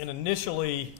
And initially,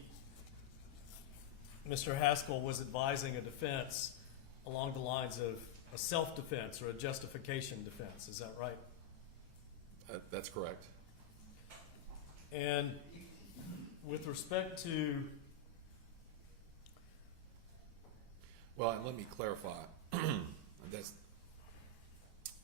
Mr. Haskell was advising a defense along the lines of a self-defense or a justification defense. Is that right? That's correct. And with respect to, Well, and let me clarify.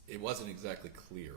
It wasn't exactly clear.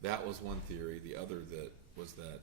That was one theory. The other that was that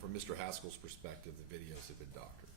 from Mr. Haskell's perspective, the videos had been doctored.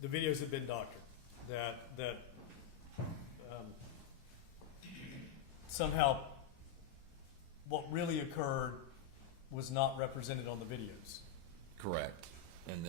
the videos have been doctored, that somehow what really occurred was not represented on the videos. Correct, and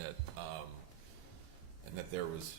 that there was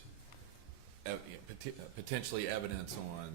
potentially evidence on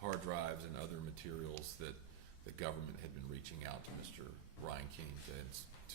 hard drives and other materials that the government had been reaching out to Mr. Reinking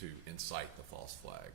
to incite the false flag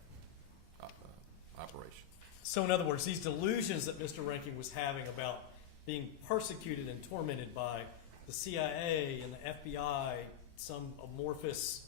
operation. So in other words, these delusions that Mr. Reinking was having about being persecuted and tormented by the CIA and the FBI, some amorphous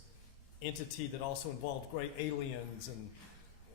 entity that also involved great aliens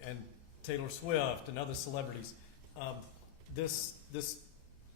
and Taylor Swift and other celebrities, this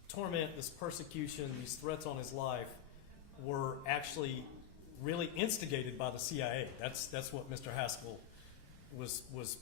torment, this persecution, these threats on his life were actually really instigated by the CIA. That's what Mr. Haskell was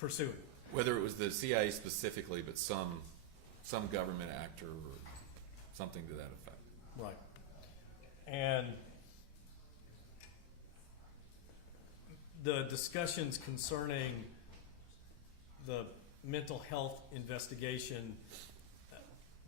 pursuing. Whether it was the CIA specifically, but some government actor or something to that effect. Right. And the discussions concerning the mental health investigation,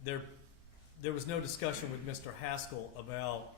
there was no discussion with Mr. Haskell about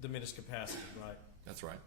diminished capacity, right? That's right.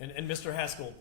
And Mr. Haskell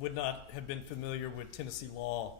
would not have been familiar with Tennessee law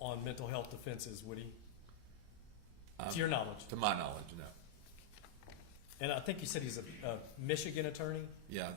on mental health defenses, would he? To your knowledge? To my knowledge, no. And I think you said he's a Michigan attorney? Yeah,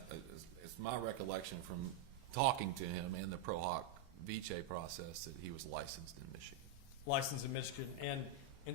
it's my recollection from talking to him and the Pro Hoc Vice process that he was licensed in Michigan. Licensed in Michigan, and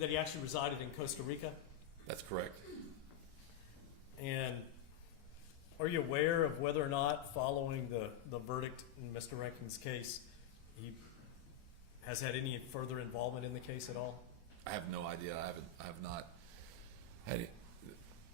that he actually resided in Costa Rica? That's correct. And are you aware of whether or not, following the verdict in Mr. Ranking's case, he has had any further involvement in the case at all? I have no idea. I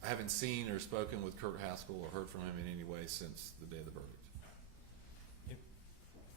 haven't seen or spoken with Kurt Haskell or heard from him in any way since the day of the verdict.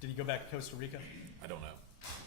Did he go back to Costa Rica? I don't know.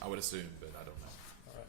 I would assume, but I don't know. All right.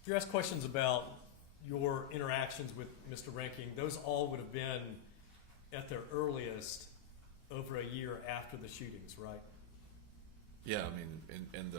If you ask questions about your interactions with Mr. Reinking, those all would have been at their earliest over a year after the shootings, right? Yeah, I mean, and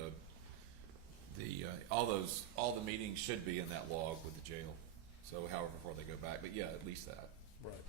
all the meetings should be in that log with the jail. So however far they go back, but yeah, at least that. Right.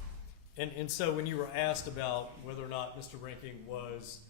And so when you were asked about whether or not Mr. Reinking was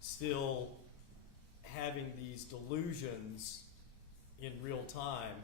still having these delusions in real time,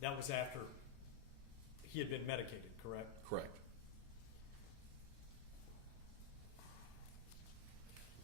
that was after he had been medicated, correct? Correct.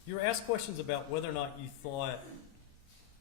You were asked questions about whether or not you thought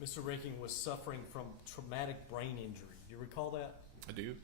Mr. Reinking was suffering from traumatic brain injury. Do you recall that? I do.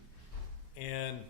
And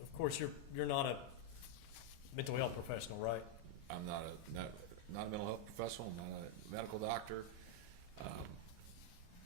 of course, you're not a mental health professional, right? I'm not a mental health professional. I'm not a medical doctor.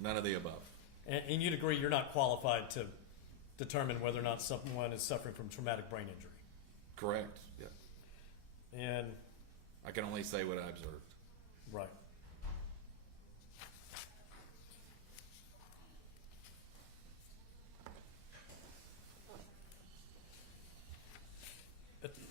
None of the above. And you'd agree you're not qualified to determine whether or not someone is suffering from traumatic brain injury. Correct. Yeah. And I can only say what I observed. right.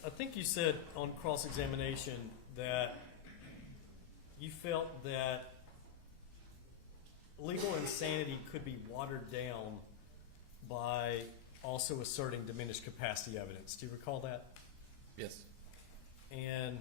I think you said on cross-examination that you felt that legal insanity could be watered down by also asserting diminished capacity evidence. Do you recall that? Yes. And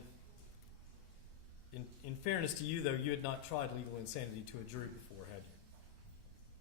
in fairness to you, though, you had not tried legal insanity to a jury before, had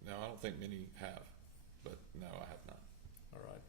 No, I don't think many have, but no, I have not. All right.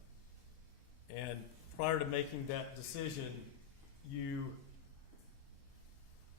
And prior to making that decision, you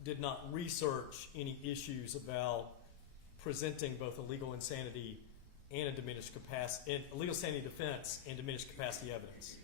did not research any issues about presenting both a legal insanity and a diminished capacity, and a legal insanity defense and diminished capacity evidence.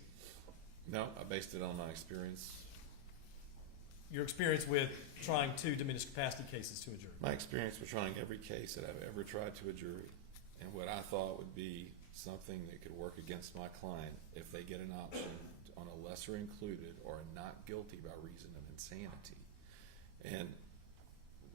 No, I based it on my experience. Your experience with trying two diminished capacity cases to a jury. My experience with trying every case that I've ever tried to a jury, and what I thought would be something that could work against my client if they get an option on a lesser included or a not guilty by reason of insanity. And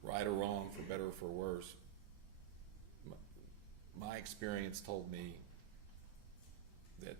right or wrong, for better or for worse, my experience told me that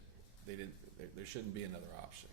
there shouldn't be another option.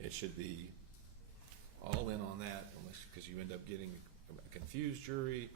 It should be all in on that, because you end up getting a confused jury.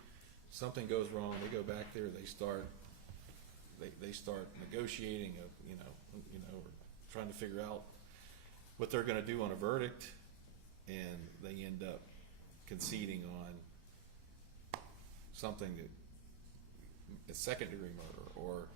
Something goes wrong, they go back there, they start negotiating, or trying to figure out what they're going to do on a verdict, and they end up conceding on something that is second-degree murder, or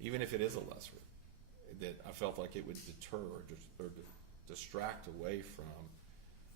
even if it is a lesser, that I felt like it would deter or distract away from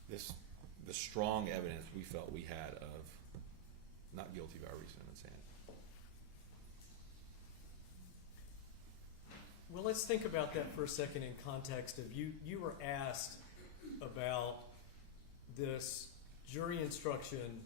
the strong evidence we felt we had of not guilty by reason of insanity. Well, let's think about that for a second in context of you were asked about this jury instruction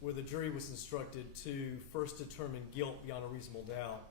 where the jury was instructed to first determine guilt beyond a reasonable doubt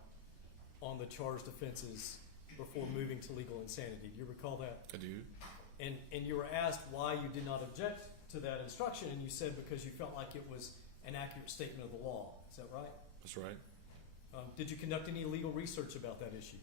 on the charged offenses before moving to legal insanity. Do you recall that? I do. And you were asked why you did not object to that instruction, and you said because you felt like it was an accurate statement of the law. Is that right? That's right. Did you conduct any legal research about that issue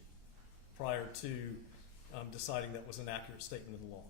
prior to deciding that was an accurate statement of the law?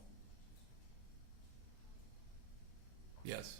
Yes.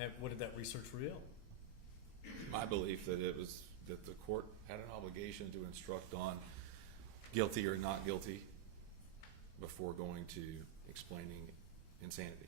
And what did that research reveal? My belief that it was that the court had an obligation to instruct on guilty or not guilty before going to explaining insanity.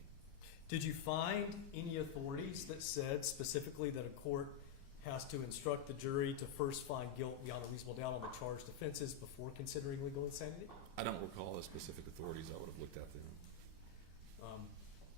Did you find any authorities that said specifically that a court has to instruct the jury to first find guilt beyond a reasonable doubt on the charged offenses before considering legal insanity? I don't recall the specific authorities. I would have looked at them.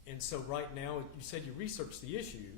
And so right now, you said you researched the issue,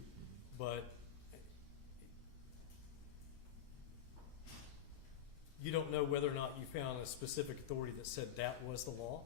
but you don't know whether or not you found a specific authority that said that was the law?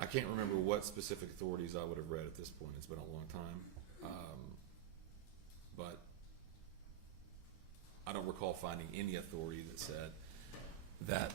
I can't remember what specific authorities I would have read at this point. It's been a long time. But I don't recall finding any authority that said that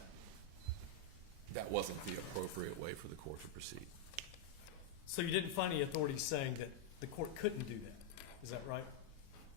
that wasn't the appropriate way for the court to proceed. So you didn't find any authorities saying that the court couldn't do that. Is that right?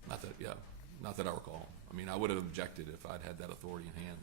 Not that I recall. I mean, I would have objected if I'd had that authority in hand.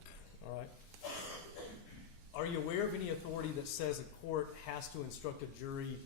All right. Are you aware of any authority that says a court has to instruct a jury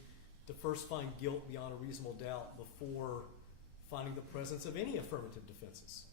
to first find guilt beyond a reasonable doubt before finding the presence of any affirmative defenses?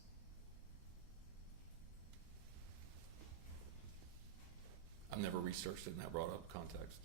I've never researched it in that brought up context.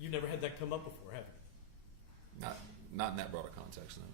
You never had that come up before, have you? Not in that broader context, no.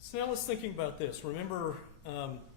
So now let's think about this. Remember,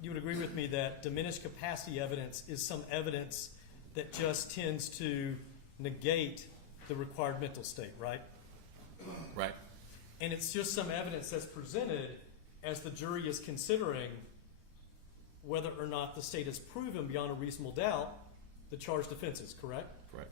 you would agree with me that diminished capacity evidence is some evidence that just tends to negate the required mental state, right? Right. And it's just some evidence that's presented as the jury is considering whether or not the state has proven beyond a reasonable doubt the charged offenses, correct? Correct.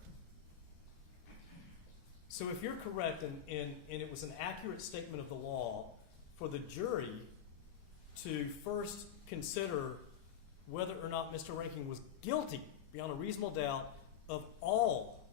So if you're correct and it was an accurate statement of the law for the jury to first consider whether or not Mr. Reinking was guilty beyond a reasonable doubt of all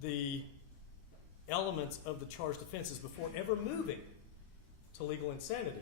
the elements of the charged offenses before ever moving to legal insanity,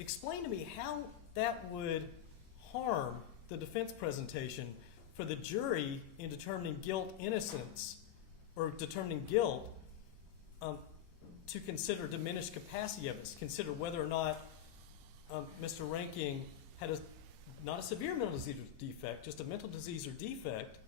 explain to me how that would harm the defense presentation for the jury in determining guilt, innocence, or determining guilt to consider diminished capacity evidence, consider whether or not Mr. Reinking had not a severe mental disease or defect, just a mental disease or defect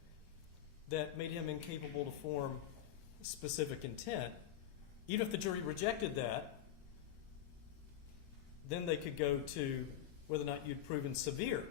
that made him incapable to form specific intent, even if the jury rejected that, then they could go to whether or not you'd proven severe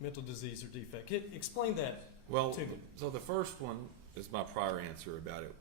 mental disease or defect. Explain that Well, to me. so the first one is my prior answer about it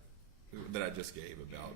that I just gave about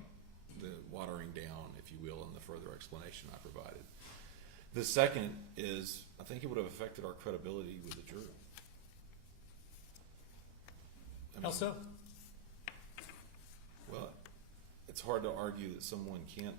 the watering down, if you will, and the further explanation I provided. The second is, I think it would have affected our credibility with the jury. I How mean, so? Well, it's hard to argue that someone can't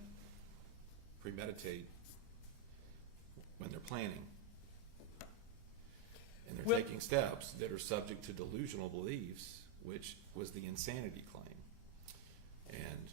premeditate when they're planning. And they're Well- taking steps that are subject to delusional beliefs, which was the insanity claim. And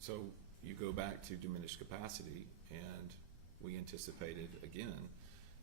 so you go back to diminished capacity, and we anticipated, again,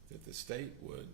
that the state would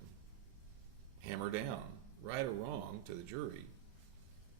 hammer down, right or wrong, to the jury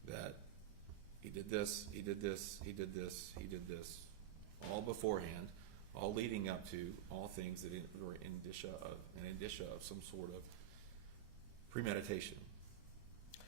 that he did this, he did this, he did this, he did this, all beforehand, all leading up to all things that were an indicia of some sort of premeditation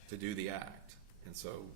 to do the act. And so,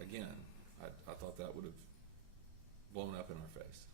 again, I thought that would have blown up in our face.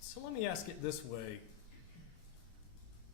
So let me ask it this way.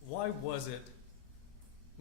Why was it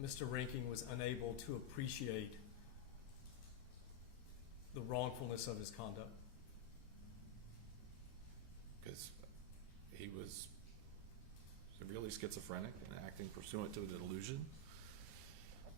Mr. Reinking was unable to appreciate the wrongfulness of his conduct? Because he was severely schizophrenic and acting pursuant to a delusion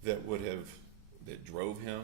that drove him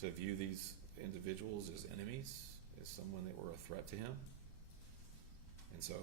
to view these individuals as enemies, as someone that were a threat to him. And so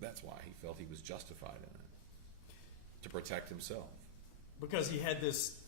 that's why he felt he was justified in it, to protect himself. Because he had this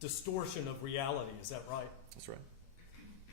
distortion of reality, is that right? That's right.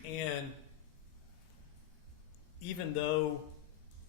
And even though,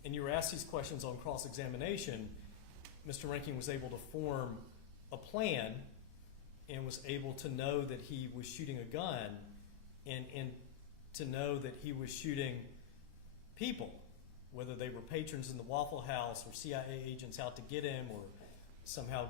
and you were asked these questions on cross-examination, Mr. Reinking was able to form a plan and was able to know that he was shooting a gun and to know that he was shooting people, whether they were patrons in the Waffle House or CIA agents out to get him or somehow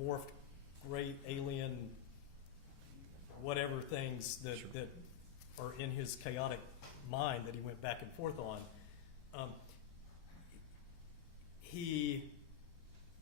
morphed great alien whatever things that, Sure. that are in his chaotic mind that he went back and forth on. He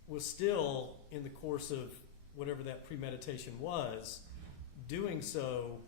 was still, in the course of whatever that premeditation was, doing so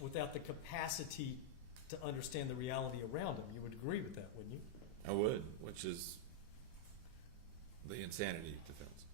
without the capacity to understand the reality around him. You would agree with that, wouldn't you? I would, which is the insanity defense.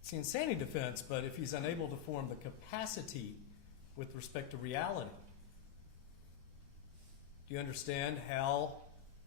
It's the insanity defense, but if he's unable to form the capacity with respect to reality, do you understand how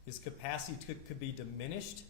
his capacity could be diminished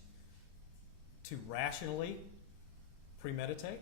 to rationally premeditate?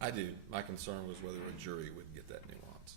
I do. My concern was whether a jury would get that nuance.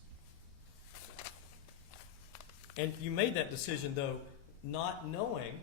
And you made that decision, though, not knowing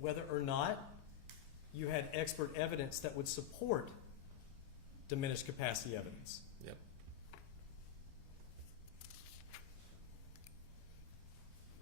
whether or not you had expert evidence that would support diminished capacity evidence. Yep.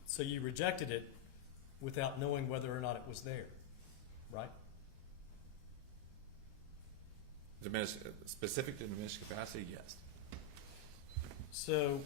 So you rejected it without knowing whether or not it was there, right? Specific to diminished capacity, yes. So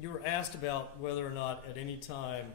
you were asked about whether or not at any time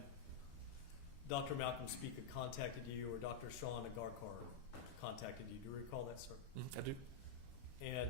Dr. Malcolm Speaker contacted you or Dr. Sean Agarkar contacted you. Do you recall that, sir? I do. And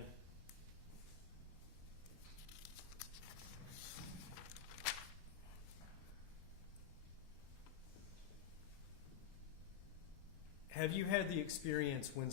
have you had the experience when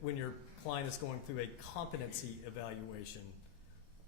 when your client is going through a competency evaluation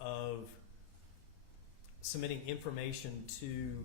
of submitting information to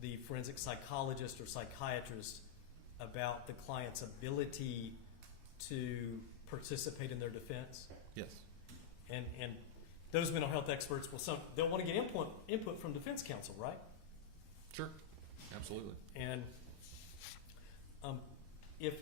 the forensic psychologist or psychiatrist about the client's ability to participate in their defense? Yes. And those mental health experts they'll want to get input from defense counsel, right? Sure. Absolutely. And if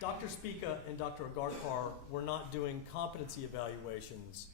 Dr. Dr. Spica and Dr. Agarkar were not doing competency evaluations,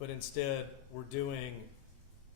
but instead were doing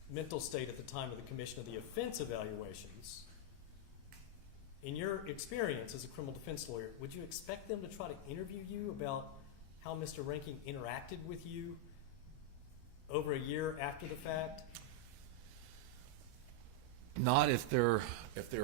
mental state at the time of the commission of the offense evaluations. In your experience as a criminal defense lawyer, would you expect them to try to interview you about how Mr. Reinking interacted with you over a year after the fact? Not if their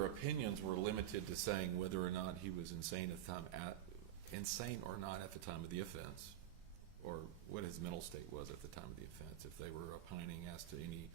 opinions were limited to saying whether or not he was insane at the time, insane or not at the time of the offense, or what his mental state was at the time of the offense. If they were opining as to any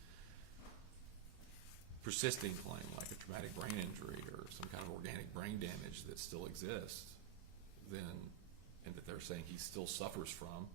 persisting claim like a traumatic brain injury or some kind of organic brain damage that still exists, then, and that they're saying he still suffers from,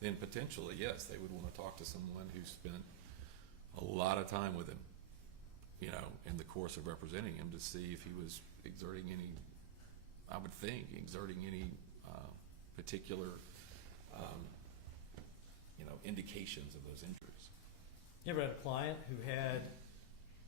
then potentially, yes, they would want to talk to someone who spent a lot of time with him, you know, in the course of representing him, to see if he was exerting any, I would think, exerting any particular, you know, indications of those injuries. You ever had a client who had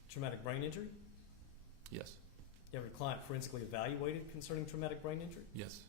traumatic brain injury? Yes. You ever had a client forensically evaluated concerning traumatic brain injury? Yes.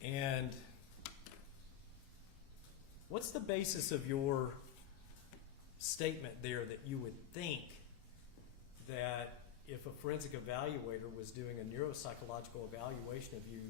And what's the basis of your statement there that you would think that if a forensic evaluator was doing a neuropsychological evaluation of you,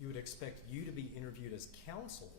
you would expect you to be interviewed as counsel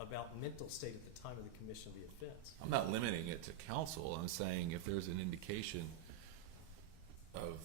about mental state at the time of the commission of the offense? I'm not limiting it to counsel. I'm saying if there's an indication of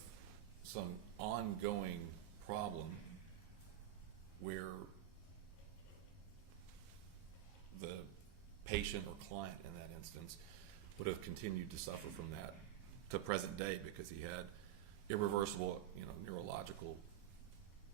some ongoing problem where the patient or client in that instance would have continued to suffer from that to present day because he had irreversible, you know, neurological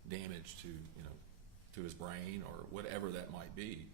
damage to, you know, to his brain or whatever that might be.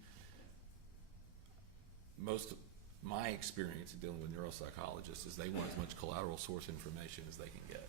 Most of my experience in dealing with neuropsychologists is they want as much collateral source information as they can get.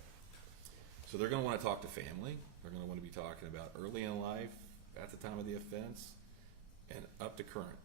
So they're going to want to talk to family. They're going to want to be talking about early in life, at the time of the offense, and up to current,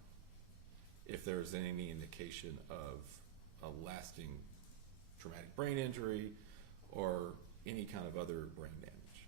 if there's any indication of a lasting traumatic brain injury or any kind of other brain damage.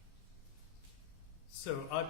So I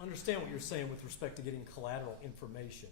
understand what you're saying with respect to getting collateral information.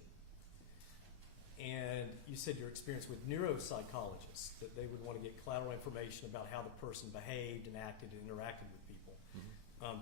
And you said your experience with neuropsychologists, that they would want to get collateral information about how the person behaved and acted and interacted with people. Mm-hmm.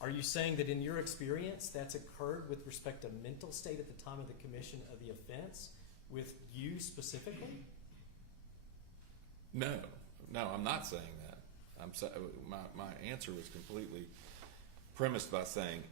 Are you saying that in your experience that's occurred with respect to mental state at the time of the commission of the offense with you specifically? No, I'm not saying that. My answer was completely premised by saying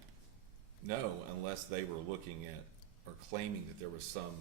no, unless they were looking at or claiming that there was some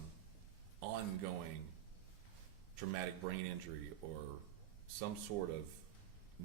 ongoing traumatic brain injury or some sort of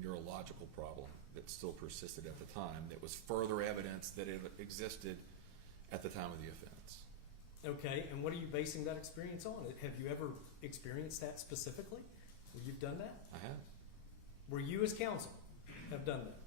neurological problem that still persisted at the time that was further evidence that it existed at the time of the offense. Okay, and what are you basing that experience on? Have you ever experienced that specifically, where you've done that? I have. Where you as counsel have done that,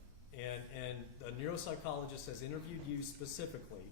and a neuropsychologist has interviewed you specifically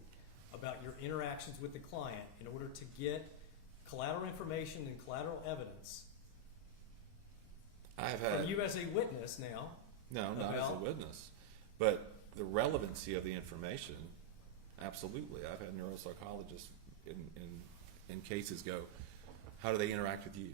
about your interactions with the client in order to get collateral information and collateral evidence I've had from you as a witness now. No, not as a witness, but the relevancy of the information, absolutely. I've had neuropsychologists in cases go, how do they interact with you?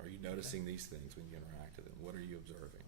Are you noticing these things when you interact with them? What are you observing?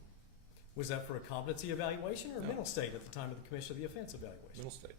Was that for a competency evaluation or a No. mental state at the time of the commission of the offense evaluation? Mental state.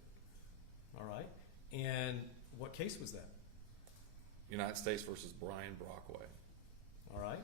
All right. And what case was that? United States versus Brian Brockway. All right.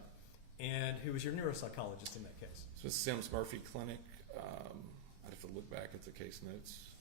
And who was your neuropsychologist in that case? So Sims Murphy Clinic. I'd have to look back at the case notes.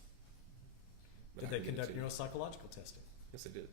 But Did I they can give it conduct to you. neuropsychological testing? Yes, they did.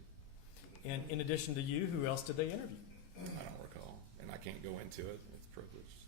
And in addition to you, who else did they interview? I don't recall, and I can't go into it. It's privileged.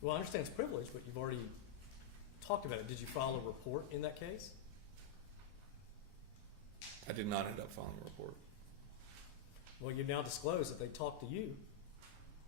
Well, I understand it's privileged, but you've already talked about it. Did you file a report in that case? I did not end up filing a report. Well, you've now disclosed that they talked to you,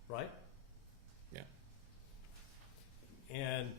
right? Yeah. And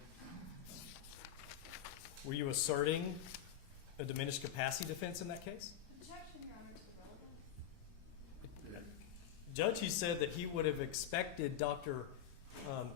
were you asserting a diminished capacity defense in that case? Objection, Your Honor, to the relevance. Judge, he said that he would have expected Dr.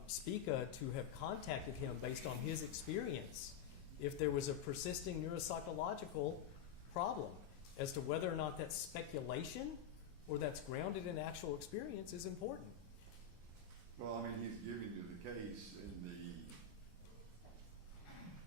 Spica to have contacted him based on his experience if there was a persisting neuropsychological problem. As to whether or not that's speculation or that's grounded in actual experience is important. Well, I mean, he's giving you the case in the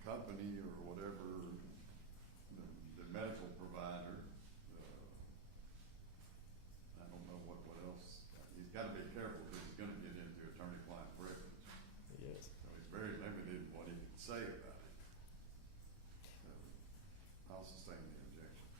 company or whatever, the medical provider. I don't know what else. He's got to be careful because he's going to get into attorney-client privilege. Yes. So he's very limited in what he can say about it. So I'll sustain the objection.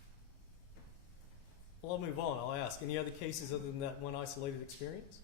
Well, I'll move on. I'll ask, any other cases other than that one isolated experience?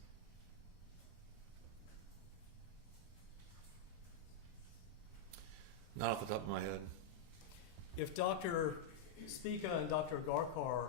Not off the top of my head. If Dr. Spica and Dr. Agarkar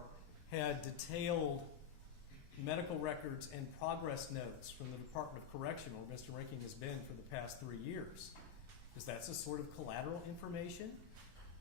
had detailed medical records and progress notes from the Department of Correction, where Mr. Reinking has been for the past 3 years, is that a sort of collateral information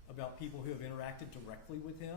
about people who have interacted directly with him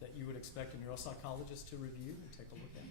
that you would expect a neuropsychologist to review and take a look at?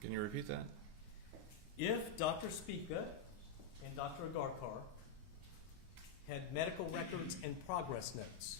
Can you repeat that? If Dr. Spica and Dr. Agarkar had medical records and progress notes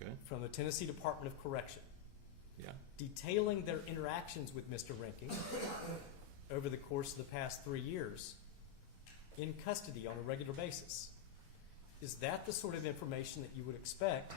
Okay. from the Tennessee Department of Correction Yeah. detailing their interactions with Mr. Reinking over the course of the past 3 years in custody on a regular basis, is that the sort of information that you would expect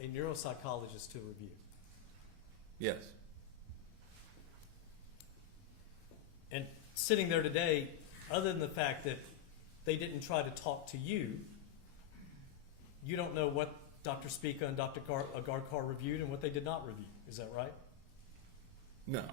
a neuropsychologist to review? Yes. And sitting there today, other than the fact that they didn't try to talk to you, you don't know what Dr. Spica and Dr. Agarkar reviewed and what they did not review. Is that right? No.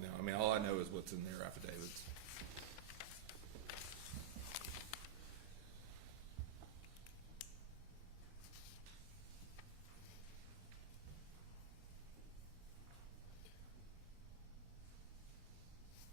No. I mean, all I know is what's in their affidavits.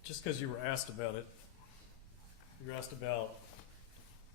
Just because you were asked about it, you were asked about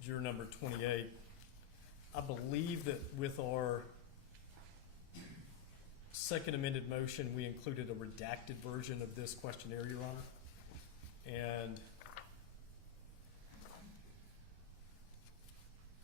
juror number 28. I believe that with our second amended motion, we included a redacted version of this questionnaire, Your Honor. And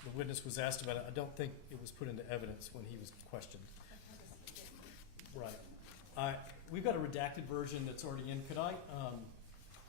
the witness was asked about it. I don't think it was put into evidence when he was questioned. Right. We've got a redacted version that's already in. Could I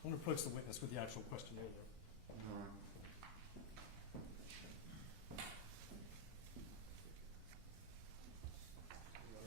want to approach the witness with the actual questionnaire, though? All right.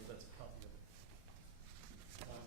That's a copy of it.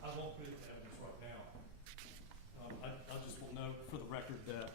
I won't put it to evidence right now. I just will note for the record that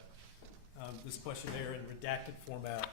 this questionnaire in redacted format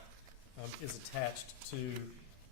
is attached to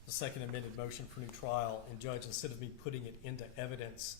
the second amended motion for new trial. And Judge, instead of me putting it into evidence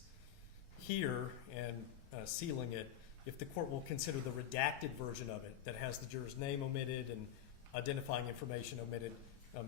here and sealing it, if the court will consider the redacted version of it that has the juror's name omitted and identifying information omitted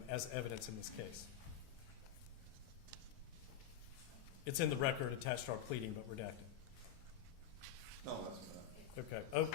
as evidence in this case. It's in the record attached to our pleading, but redacted. No, that's not. Okay. Oh,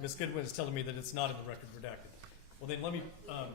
Ms. Goodwin is telling me that it's not in the record redacted. Well, then let me, The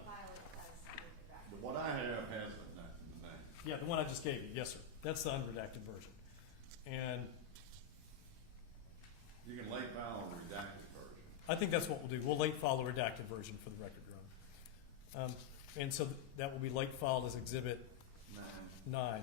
one I have has the name. yeah, the one I just gave you. Yes, sir. That's the unredacted version. And You can late file a redacted version. I think that's what we'll do. We'll late file a redacted version for the record, Your Honor. And so that will be late filed as Exhibit 9.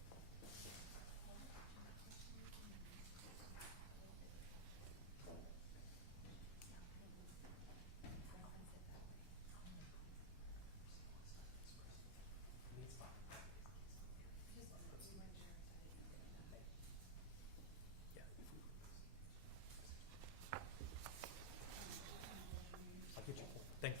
I get your point. Thank you.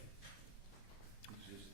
It's just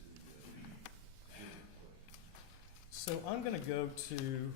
So I'm going to go to,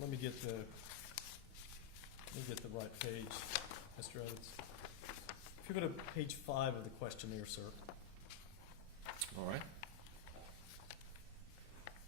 let me get the right page, Mr. Evans. If you go to page 5 of the questionnaire, sir, All right.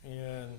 and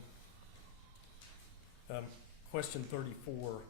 question 34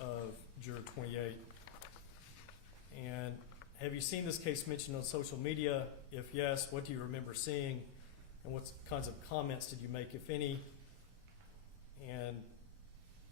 of juror 28. And have you seen this case mentioned on social media? If yes, what do you remember seeing? And what kinds of comments did you make, if any? And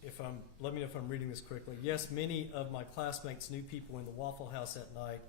let me know if I'm reading this correctly. Yes, many of my classmates knew people in the Waffle House at night,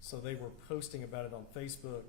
so they were posting about it on Facebook.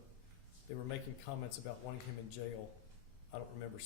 They were making comments about wanting him in jail. I don't remember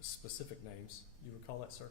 specific names. You recall that, sir?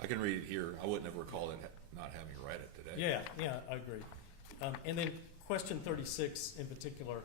I can read it here. I wouldn't have recalled it not having read it today. Yeah, I agree. And then question 36 in particular,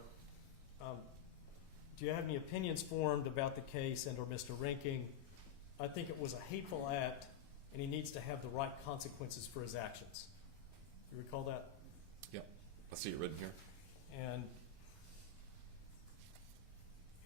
do you have any opinions formed about the case and or Mr. Reinking? I think it was a hateful act and he needs to have the right consequences for his actions. You recall that? Yep. I see it written here. And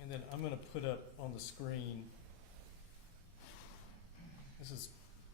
then I'm going to put up on the screen, this is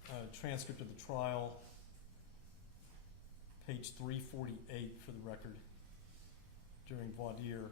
a transcript of the trial, page 348 for the record, during voir dire.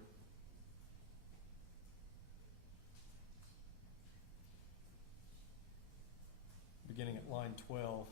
Beginning at line 12.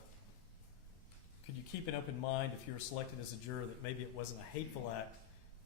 Could you keep an open mind if you were selected as a juror that maybe it wasn't a hateful act,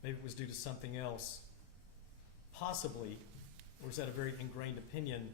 maybe it was due to something else, possibly, or is that a very ingrained opinion?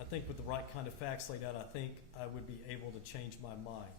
I think with the right kind of facts laid out, I think I would be able to change my mind.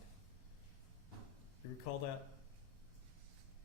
You recall that?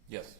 Yes.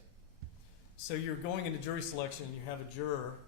So you're going into jury selection and you have a juror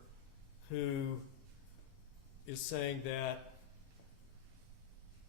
who is saying that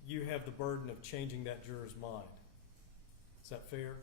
you have the burden of changing that juror's mind. Is that fair?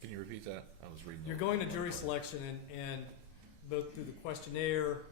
Can you repeat that? I was reading. You're going to jury selection and both through the questionnaire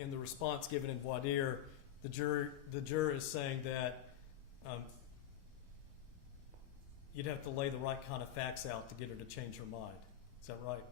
and the response given in voir dire, the juror is saying that you'd have to lay the right kind of facts out to get her to change her mind. Is that right?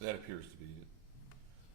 That appears to be it.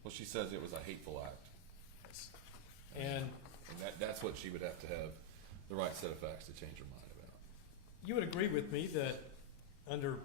Well, she says it was a hateful act. And that's what she would have to have the right set of facts to change her mind about. you would agree with me that under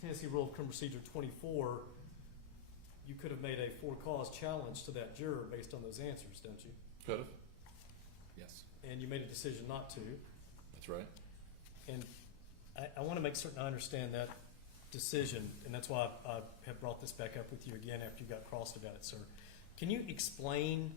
Tennessee Rule of Criminal Procedure 24, you could have made a for-cause challenge to that juror based on those answers, don't you? Could have. Yes, And you made a decision not to. that's right. And I want to make certain I understand that decision, and that's why I have brought this back up with you again after you got crossed about it, sir. Can you explain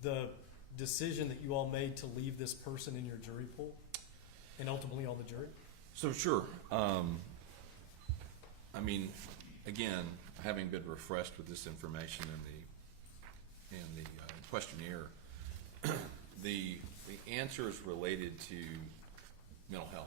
the decision that you all made to leave this person in your jury pool and ultimately on the jury? So sure. I mean, again, having been refreshed with this information in the questionnaire, the answers related to mental health,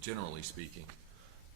generally speaking,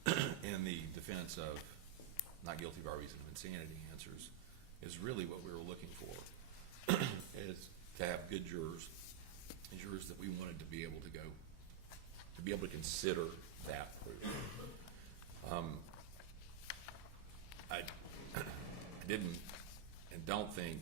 and the defense of not guilty by reason of insanity answers is really what we were looking for, is to have good jurors, and jurors that we wanted to be able to consider that proof. I didn't and don't think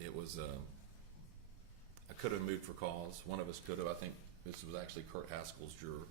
it was I could have moved for cause. One of us could have. I think this was actually Kurt Haskell's juror,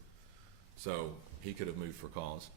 so he could have moved for cause.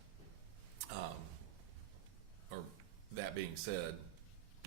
Or that being said,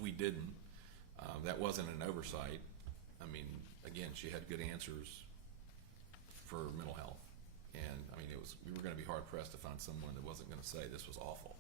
we didn't. That wasn't an oversight. I mean, again, she had good answers for mental health, and I mean, we were going to be hard pressed to find someone that wasn't going to say this was awful.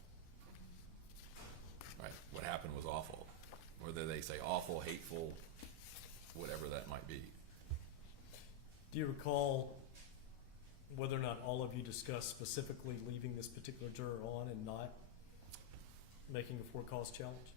Right? What happened was awful. Whether they say awful, hateful, whatever that might be. Do you recall whether or not all of you discussed specifically leaving this particular juror on and not making a for-cause challenge?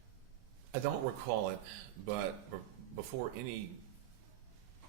I don't recall it, but before any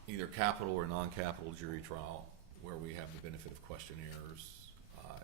either capital or non-capital jury trial where we have the benefit of questionnaires,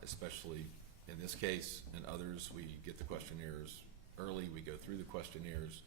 especially in this case and others, we get the questionnaires early, we go through the questionnaires,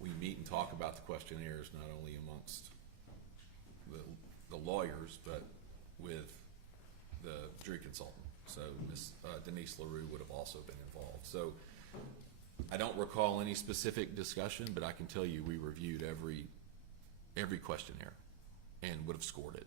we meet and talk about the questionnaires not only amongst the lawyers but with the jury consultant. So Ms. Denise LaRue would have also been involved. So I don't recall any specific discussion, but I can tell you we reviewed every questionnaire and would have scored it.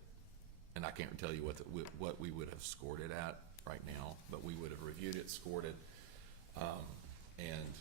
And I can't tell you what we would have scored it at right now, but we would have reviewed it, scored it, and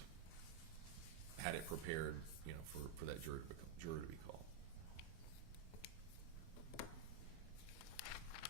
had it prepared, for that juror to be called.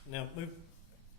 Now,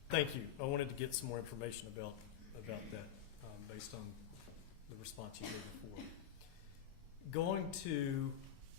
thank you. I wanted to get some more information about that based on the response you gave before. Going to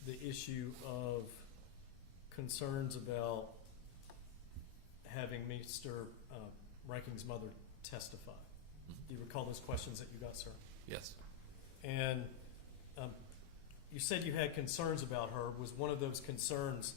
the issue of concerns about having Mr. Ranking's mother testify. Do you recall those questions that you got, sir? Yes. And you said you had concerns about her. Was one of those concerns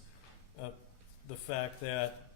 the fact that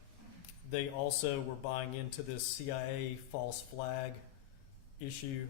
they also were buying into this CIA false flag issue?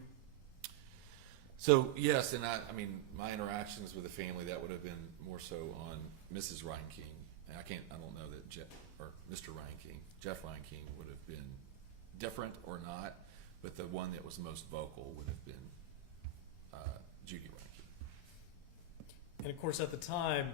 So yes, and I mean, my interactions with the family, that would have been more so on Mrs. Reinking. And I don't know that Mr. Reinking, Jeff Reinking would have been different or not, but the one that was most vocal would have been Judy Reinking. And of course, at the time,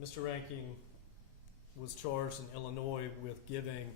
Mr. Ranking was charged in Illinois with giving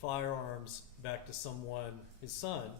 firearms back to someone, his son,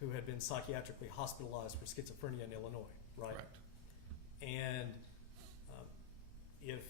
who had been psychiatrically hospitalized for schizophrenia in Illinois, right? Correct. And if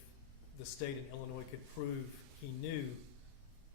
the state in Illinois could prove he knew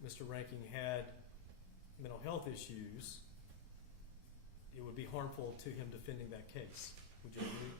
Mr. Ranking had mental health issues, it would be harmful to him defending that case. Would you agree?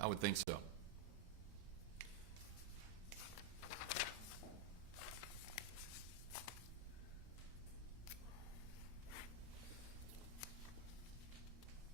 I would think so.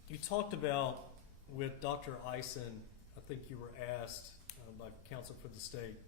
You talked about with Dr. Eisen, I think you were asked by counsel for the state,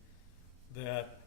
that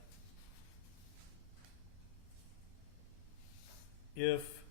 if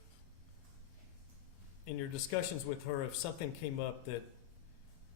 in your discussions with her, if something came up that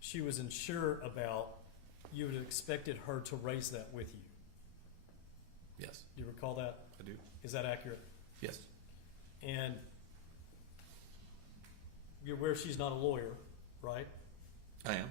she was unsure about, you would have expected her to raise that with you. Yes, Do you recall that? I do. Is that accurate? Yes. And you're aware she's not a lawyer, right? I am.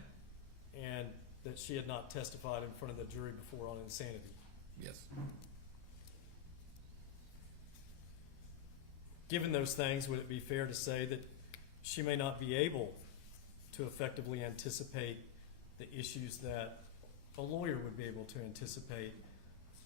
And that she had not testified in front of the jury before on insanity. Yes. Given those things, would it be fair to say that she may not be able to effectively anticipate the issues that a lawyer would be able to anticipate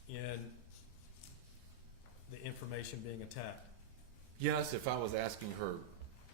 in the information being attacked? Yes, if I was asking her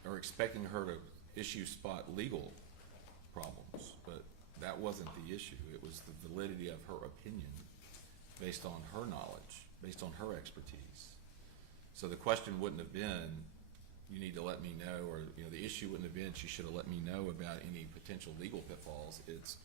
or expecting her to issue spot legal problems, but that wasn't the issue. It was the validity of her opinion based on her knowledge, based on her expertise. So the question wouldn't have been, you need to let me know, or the issue wouldn't have been, she should have let me know about any potential legal pitfalls. It's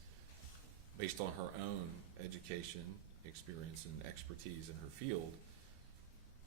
based on her own education, experience, and expertise in her field.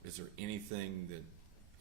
Is there anything that,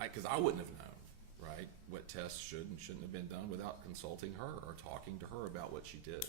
because I wouldn't have known, right, what tests should and shouldn't have been done without consulting her or talking to her about what she did.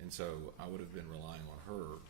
And so I would have been relying on her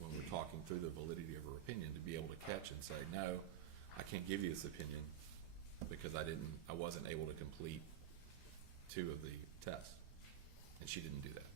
when we're talking through the validity of her opinion to be able to catch and say, no, I can't give you this opinion because I wasn't able to complete 2 of the tests. And she didn't do that.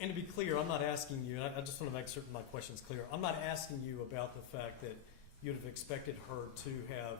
And to be clear, I'm not asking you, and I just want to make certain my question's clear. I'm not asking you about the fact that you'd have expected her to have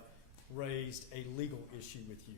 raised a legal issue with you,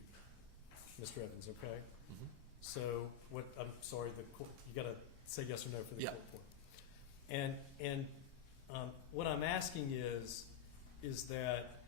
Mr. Evans, okay? Mm-hmm. So I'm sorry, the court, you got to say yes or no for the Yeah. court. And what I'm asking is that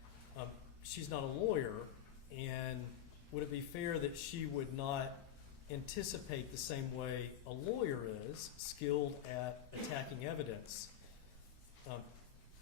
she's not a lawyer, and would it be fair that she would not anticipate the same way a lawyer is, skilled at attacking evidence,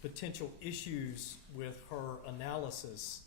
potential issues with her analysis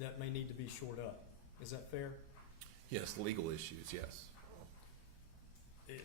that may need to be shored up? Is that fair? Yes, legal issues, yes.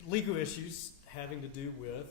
Legal issues having to do with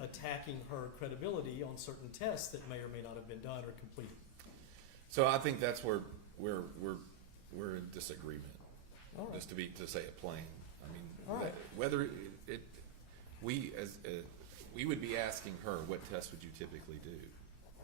attacking her credibility on certain tests that may or may not have been done or completed. So I think that's where we're in disagreement. All right. Just to say it plain. I mean, All right. whether we would be asking her, what tests would you typically do,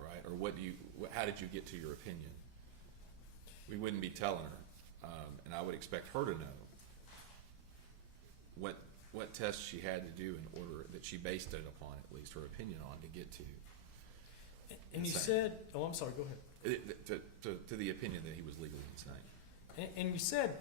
right? Or how did you get to your opinion? We wouldn't be telling her, and I would expect her to know what tests she had to do in order that she based it upon, at least her opinion on, to get to. And you Insane. said, oh, I'm sorry, go ahead. To the opinion that he was legally insane. And you said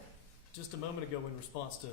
just a moment ago in response to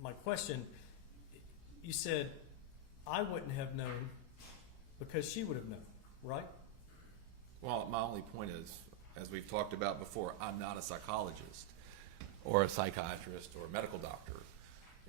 my question, you said, I wouldn't have known because she would have known, right? Well, my only point is, as we've talked about before, I'm not a psychologist or a psychiatrist or a medical doctor.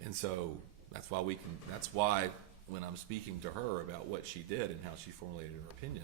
And so that's why when I'm speaking to her about what she did and how she formulated her opinion,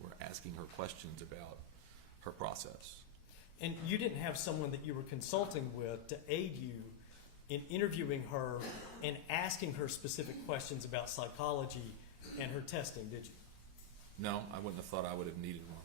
we're asking her questions about her process. And you didn't have someone that you were consulting with to aid you in interviewing her and asking her specific questions about psychology and her testing, did you? No, I wouldn't have thought I would have needed one.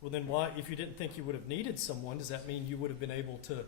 Well, then why, if you didn't think you would have needed someone, does that mean you would have been able to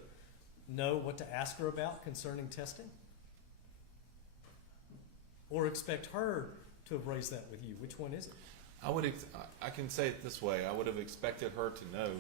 know what to ask her about concerning testing? Or expect her to have raised that with you? Which one is it? I can say it this way. I would have expected her to know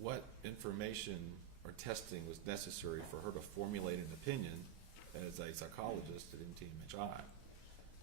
what information or testing was necessary for her to formulate an opinion as a psychologist at MTMHI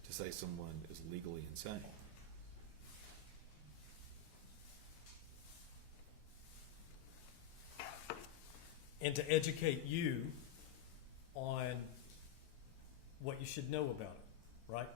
to say someone is legally insane. And to educate you on what you should know about it, right?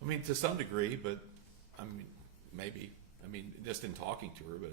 I mean, to some degree, but I mean, maybe. I mean, just in talking to her, but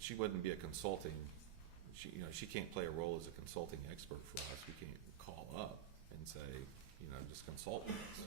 she wouldn't be a consulting, she can't play a role as a consulting expert for us. We can't call up and say, just consult with us.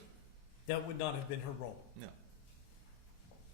That would not have been her role. No.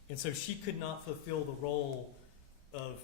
And so she could not fulfill the role of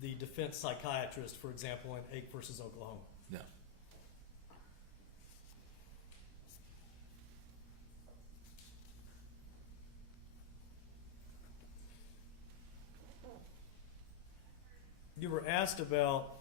the defense psychiatrist, for example, in Ake versus Oklahoma. No. You were asked about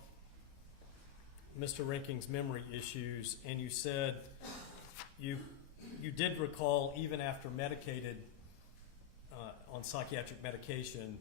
Mr. Reinking's memory issues, and you said you did recall, even after medicated on psychiatric medication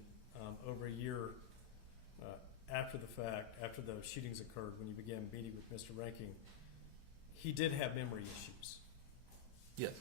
over a year after the fact, after the shootings occurred, when you began meeting with Mr. Reinking, he did have memory issues. Yes.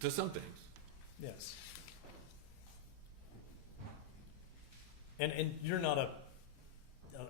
To some things. Yes. And you're not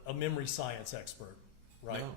a memory science expert, right? No.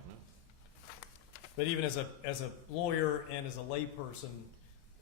But even as a lawyer and as a layperson,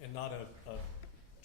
and not a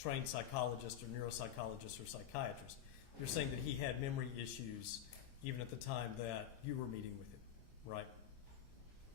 trained psychologist or neuropsychologist or psychiatrist, you're saying that he had memory issues even at the time that you were meeting with him, right?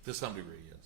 To some degree, yes.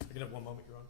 I can have one moment, Your Honor.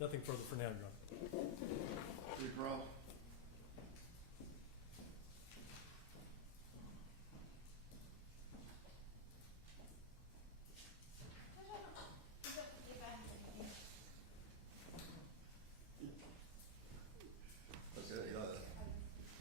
Nothing further for now, Your Honor. Chief Ross? Okay,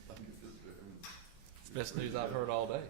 I'll get this, Best news I've heard all day.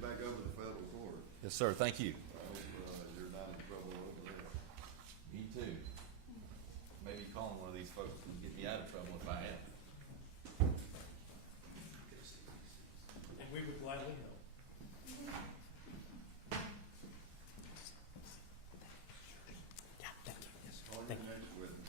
get back over to federal court. Yes, sir. Thank you. I hope you're not in trouble over there. Me too. Maybe calling one of these folks can get me out of trouble if I am. And we would gladly help. Call your next witness.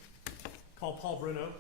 Call Paul Bruno.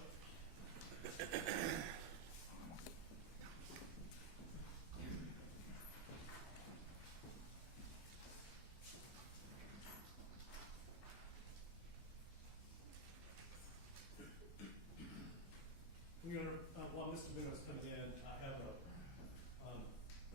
Your Honor, while Mr. Bruno's coming in, I have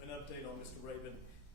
an update on Mr. Raven.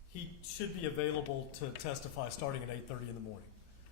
He should be available to testify starting at 8:30 in the morning.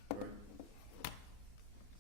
Great.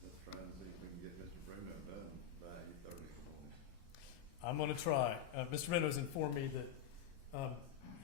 Let's try and see if we can get Mr. Bruno done by 8:30 in the morning. I'm going to try. Mr. Bruno's informed me that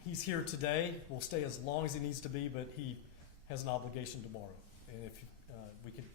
he's here today. Will stay as long as he needs to be, but he has an obligation tomorrow. And if we could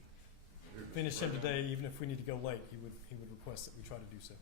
Here, Mr. finish him Bruno. today, even if we need to go late, he would request that we try to do so.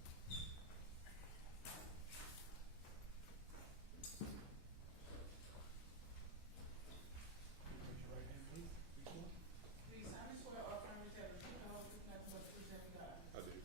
Please, I swear or affirm to tell the truth, the whole truth, nothing but the truth, and nothing but the truth. I do.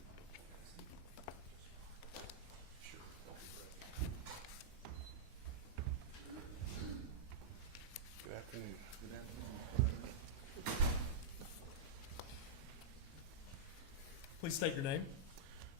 Please state your name.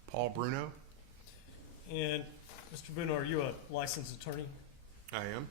Paul Bruno. And Mr. Bruno, are you a licensed attorney? I am.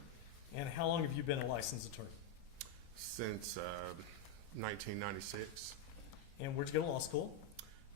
And how long have you been a licensed attorney? Since 1996, And where'd you go to law school?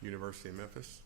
University of Memphis.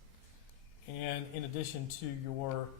And in addition to your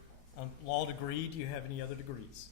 law degree, do you have any other degrees?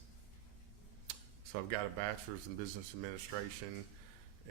So I've got a bachelor's in business administration,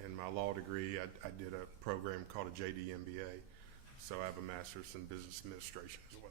and my law degree, I did a program called a JD MBA. So I have a master's in business administration as well.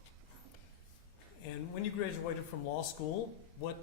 And when you graduated from law school, where'd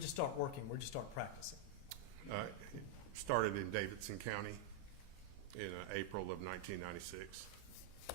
you start working? Where'd you start practicing? Started in Davidson County in April of 1996,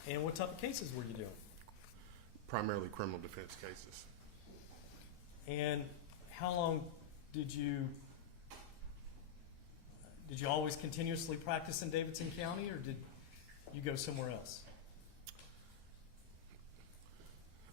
And what type of cases were you doing? primarily criminal defense cases. And how long did you always continuously practice in Davidson County, or did you go somewhere else?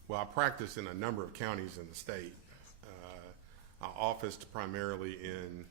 Well, I practiced in a number of counties in the state. I officed primarily in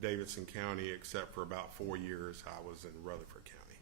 Davidson County, except for about 4 years I was in Rutherford County.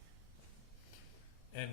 And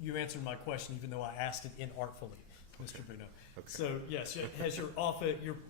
you answered my question, even though I asked it inartfully, Mr. Bruno. Okay. So yes, has your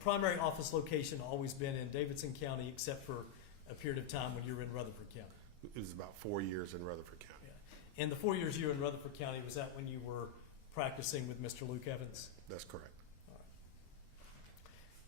primary office location always been in Davidson County, except for a period of time when you were in Rutherford County? It was about 4 years in Rutherford County. Yeah. And the 4 years you were in Rutherford County, was that when you were practicing with Mr. Luke Evans? That's correct.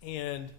And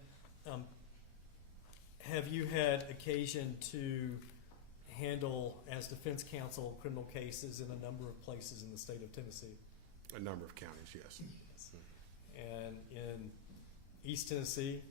have you had occasion to handle, as defense counsel, criminal cases in a number of places in the state of Tennessee? A number of counties, yes. And in East Tennessee?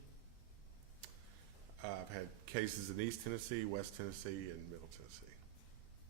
I've had cases in East Tennessee, West Tennessee, and Middle Tennessee.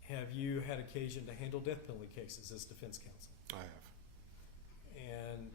Have you had occasion to handle death penalty cases as defense counsel? I have. And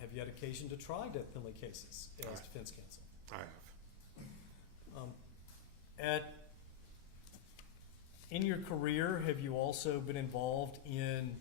have you had occasion to try death penalty cases as Right. defense counsel? I have. In your career, have you also been involved in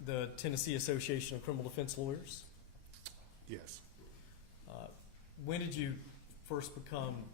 the Tennessee Association of Criminal Defense Lawyers? Yes. When did you first become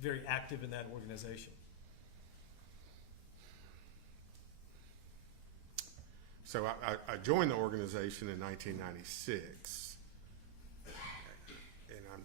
very active in that organization? So I joined the organization in 1996, and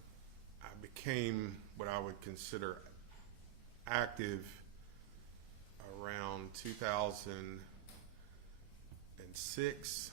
I became what I would consider active around 2006,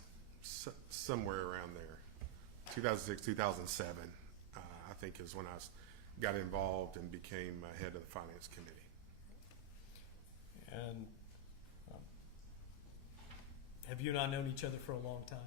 somewhere around there. 2006, 2007, I think is when I got involved and became head of the finance committee. And have you and I known each other for a long time?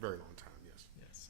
Very long time, yes. Yes.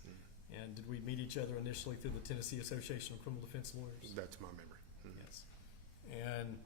And did we meet each other initially through the Tennessee Association of Criminal Defense Lawyers? That's my memory. Yes. And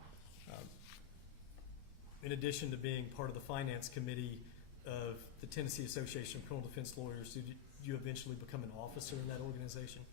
in addition to being part of the finance committee of the Tennessee Association of Criminal Defense Lawyers, did you eventually become an officer in that organization?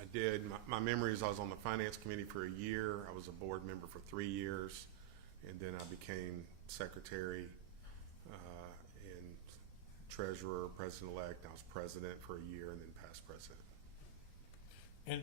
I did. My memory is I was on the finance committee for a year. I was a board member for 3 years, and then I became secretary and treasurer, president-elect. I was president for a year and then past president.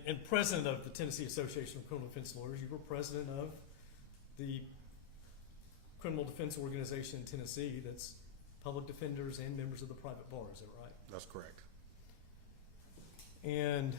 And president of the Tennessee Association of Criminal Defense Lawyers, you were president of the criminal defense organization in Tennessee that's public defenders and members of the private bar, is that right? That's correct. And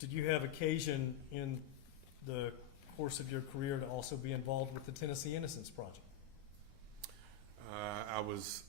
did you have occasion in the course of your career to also be involved with the Tennessee Innocence Project? I was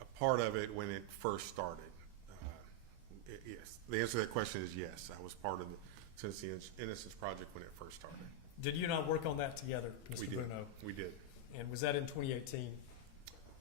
a part of it when it first started. Yes. The answer to that question is yes. I was part of the Tennessee Innocence Project when it first started. Did you and I work on that together, Mr. We did. Bruno? We did. And was that in 2018?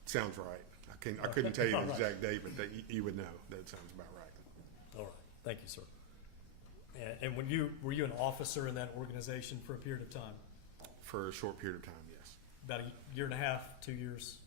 Sounds right. I couldn't tell you All the right. exact date, but you would know. That sounds about right. All right. Thank you, sir. And were you an officer in that organization for a period of time? For a short period of time, yes. About a year and a half, 2 years?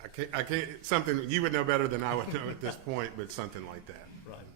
I can't, something you would know better than I would know at this point, but something like that. Right.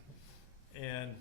And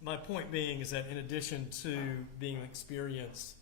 my point being is that in addition to being an experienced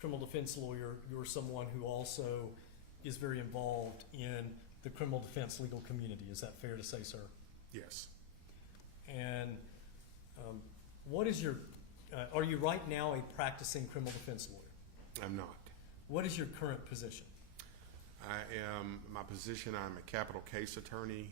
criminal defense lawyer, you're someone who also is very involved in the criminal defense legal community. Is that fair to say, sir? Yes. And what is your Are you right now a practicing criminal defense lawyer? I'm not. What is your current position? My position, I'm a capital case attorney,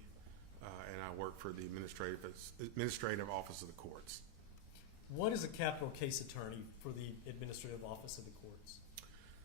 and I work for the administrative office of the courts. What is a capital case attorney for the administrative office of the courts?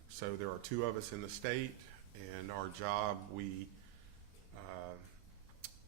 So there are two of us in the state, and our job, we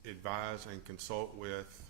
advise and consult with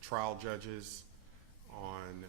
trial judges on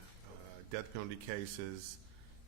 death penalty cases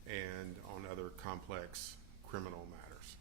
and on other complex criminal matters.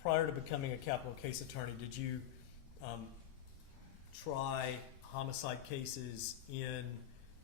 Prior to becoming a capital case attorney, did you try homicide cases in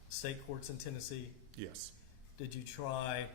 state courts in Tennessee? Yes. Did you try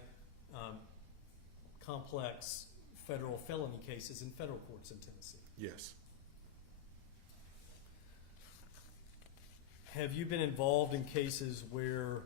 complex federal felony cases in federal courts in Tennessee? Yes. Have you been involved in cases where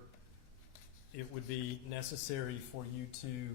it would be necessary for you to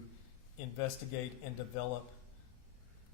investigate and develop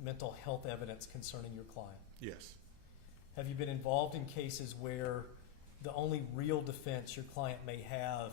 mental health evidence concerning your client? Yes. Have you been involved in cases where the only real defense your client may have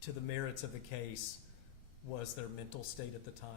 to the merits of the case was their mental state at the time?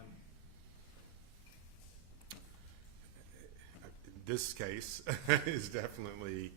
This case is definitely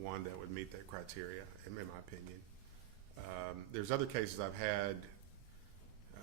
one that would meet that criteria, in my opinion. There's other cases I've had.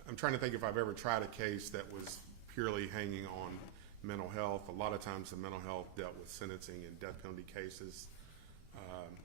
I'm trying to think if I've ever tried a case that was purely hanging on mental health. A lot of times the mental health dealt with sentencing and death penalty cases.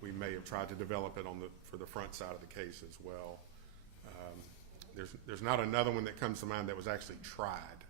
We may have tried to develop it for the front side of the case as well. There's not another one that comes to mind that was actually tried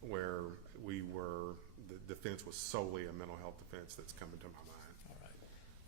where the defense was solely a mental health defense that's coming to my mind. All right.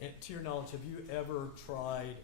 And to your knowledge, have you ever tried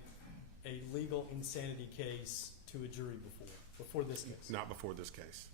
a legal insanity case to a jury before this case? Not before this case.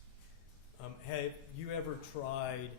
Have you ever tried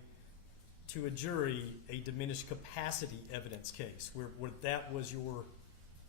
to a jury a diminished capacity evidence case where that was your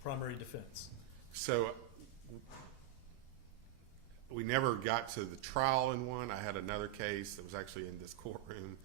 primary defense? So we never got to the trial in one. I had another case that was actually in this courtroom,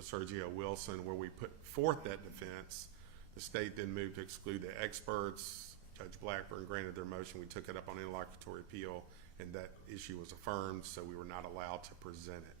Sergio Wilson, where we put forth that defense. The state then moved to exclude the experts. Judge Blackburn granted their motion. We took it up on interlocutory appeal, and that issue was affirmed, so we were not allowed to present it.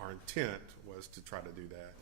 Our intent was to try to do that,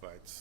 but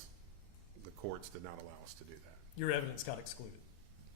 the courts did not allow us to do that. Your evidence got excluded.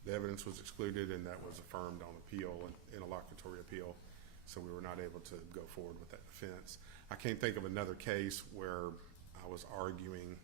The evidence was excluded, and that was affirmed on appeal, and interlocutory appeal, so we were not able to go forward with that defense. I can't think of another case where I was arguing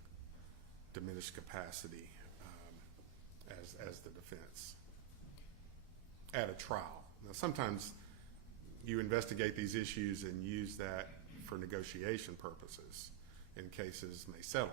diminished capacity as the defense at a trial. Now, sometimes you investigate these issues and use that for negotiation purposes, and cases may settle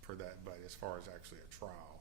for that, but as far as actually a trial,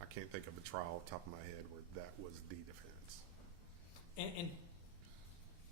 I can't think of a trial off the top of my head where that was the defense. And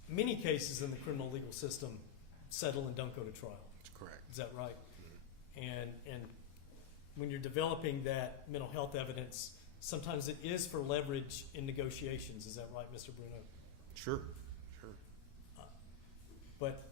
many cases in the criminal legal system settle and don't go to trial. That's correct. Is that right? Mm-hmm. And when you're developing that mental health evidence, sometimes it is for leverage in negotiations. Is that right, Mr. Bruno? Sure. But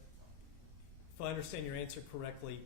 if I understand your answer correctly,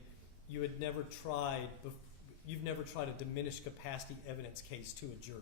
you've never tried a diminished capacity evidence case to a jury.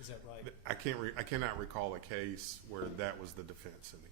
Is that right? I cannot recall a case where that was the defense in the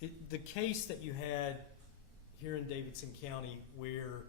case. The case that you had here in Davidson County where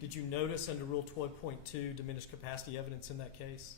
did you notice under Rule 12.2 diminished capacity evidence in that case?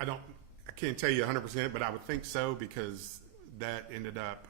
I can't tell you 100%, but I would think so, because that ended up,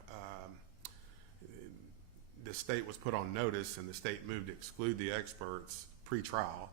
the state was put on notice and the state moved to exclude the experts pre-trial.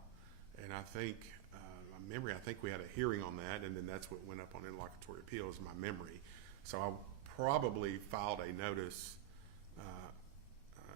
And I think, my memory, I think we had a hearing on that, and then that's what went up on interlocutory appeal is my memory. So I probably filed a notice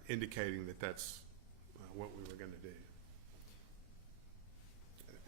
indicating that that's what we were going to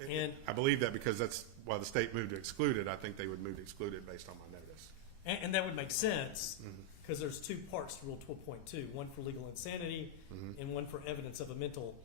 do. And I believe that because that's why the state moved to exclude it. I think they would move to exclude it based on my notice. and that would make sense because there's two parts to Rule 12.2, one for legal insanity and one for evidence of a mental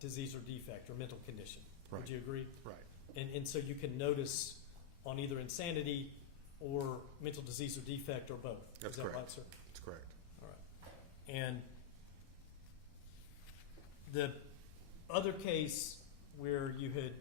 disease or defect or mental condition. Right. Would you agree? Right. And so you can notice on either insanity or mental disease or defect or both. That's Is that correct. right, sir? That's correct. All right. And the other case where you had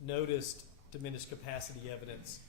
noticed diminished capacity evidence,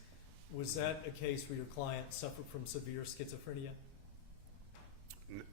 was that a case where your client suffered from severe schizophrenia?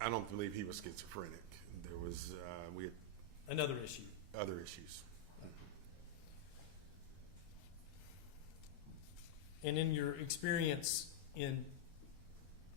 I don't believe he was schizophrenic. There was, we had Another issue. other issues. And in your experience in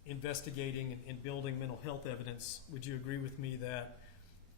investigating and building mental health evidence, would you agree with me that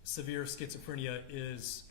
severe schizophrenia is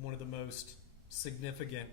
one of the most significant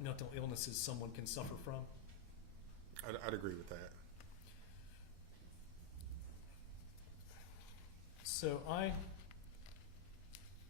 mental illnesses someone can suffer from? I'd agree with that. So I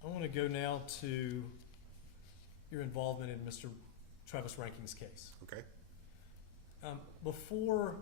want to go now to your involvement in Mr. Travis Reinking's case. Okay. Before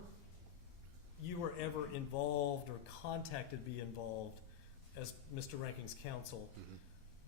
you were ever involved or contacted to be involved as Mr. Reinking's counsel,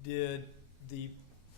did the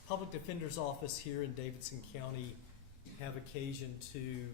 Public Defender's Office here in Davidson County have occasion to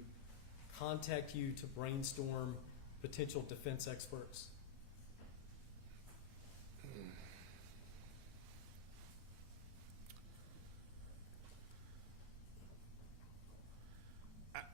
contact you to brainstorm potential defense experts?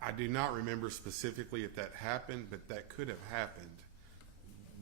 I do not remember specifically if that happened, but that could have happened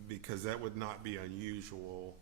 because that would not be unusual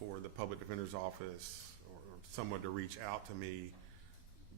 for the Public Defender's Office or someone to reach out to me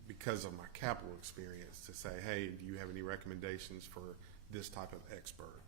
because of my capital experience to say, hey, do you have any recommendations for this type of expert?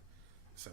So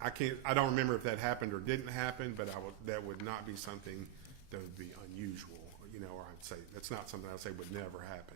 I don't remember if that happened or didn't happen, but that would not be something that would be unusual, or I'd say that's not something I would say would never happen.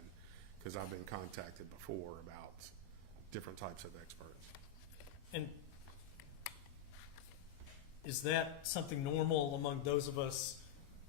Because I've been contacted before about different types of experts. And is that something normal among those of us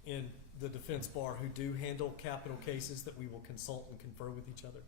in the defense bar who do handle capital cases, that we will consult and confer with each other?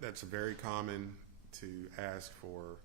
That's very common to ask for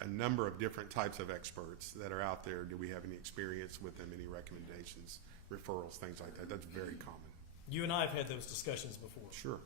a number of different types of experts that are out there. Do we have any experience with them, any recommendations, referrals, things like that? That's very common. You and I have had those discussions before. Sure.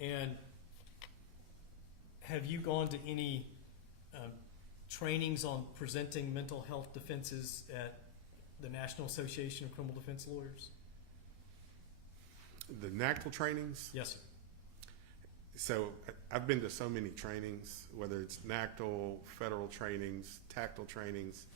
And have you gone to any trainings on presenting mental health defenses at the National Association of Criminal Defense Lawyers? The NACTL trainings? Yes, sir. So I've been to so many trainings, whether it's NACTL, federal trainings, tactile trainings.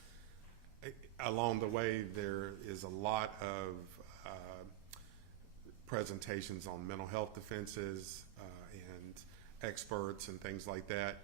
Along the way, there is a lot of presentations on mental health defenses and experts and things like that.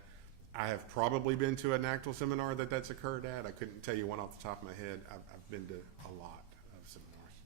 I have probably been to a NACTL seminar that's occurred at. I couldn't tell you one off the top of my head. I've been to a lot of seminars.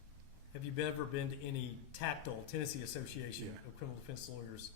Have you ever been to any TACTL, Tennessee Association of Criminal Defense Lawyers,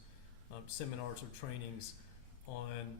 seminars or trainings on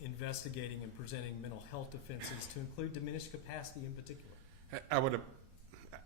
investigating and presenting mental health defenses, to include diminished capacity in particular?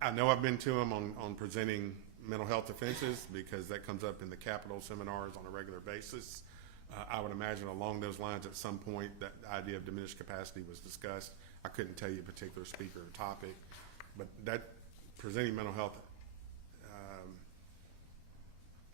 I know I've been to them on presenting mental health defenses because that comes up in the capital seminars on a regular basis. I would imagine along those lines at some point that idea of diminished capacity was discussed. I couldn't tell you a particular speaker or topic, but that presenting mental health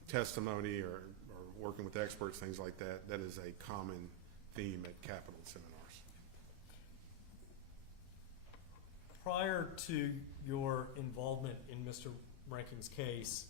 testimony or working with experts, things like that, that is a common theme at capital seminars. Prior to your involvement in Mr. Reinking's case,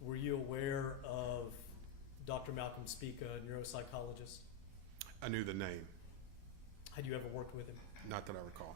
were you aware of Dr. Malcolm Spica, a neuropsychologist? I knew the name. Had you ever worked with him? Not that I recall.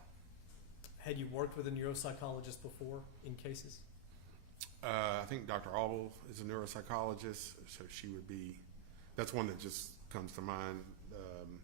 Had you worked with a neuropsychologist before in cases? I think Dr. Auble is a neuropsychologist, so she would be, that's one that just comes to mind. I'm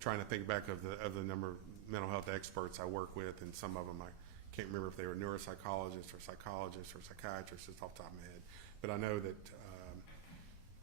trying to think back of the number of mental health experts I work with, and some of them I can't remember if they were neuropsychologists or psychologists or psychiatrists off the top of my head, but I know that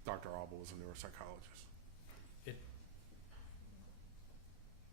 Dr. Auble was a neuropsychologist.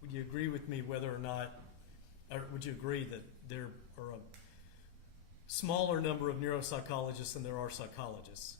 Would you agree with me whether or not, or would you agree that there are a smaller number of neuropsychologists than there are psychologists?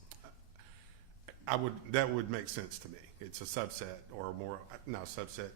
That would make sense to me. It's a subset or more, not a subset.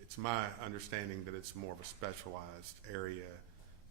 It's my understanding that it's more of a specialized area.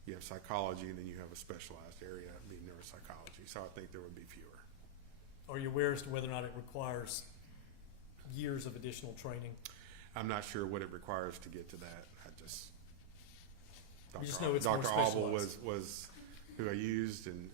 You have psychology and then you have a specialized area being neuropsychology. So I think there would be fewer. Are you aware as to whether or not it requires years of additional training? I'm not sure what it requires to get to that. You just know it's more Dr. Auble specialized. was who I used, and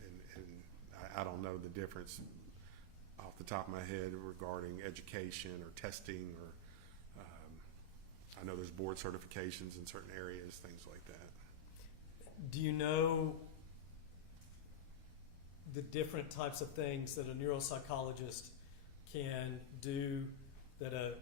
I don't know the difference off the top of my head regarding education or testing, or I know there's board certifications in certain areas, things like that. Do you know the different types of things that a neuropsychologist can do that a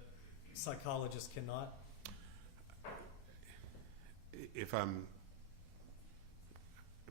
psychologist cannot?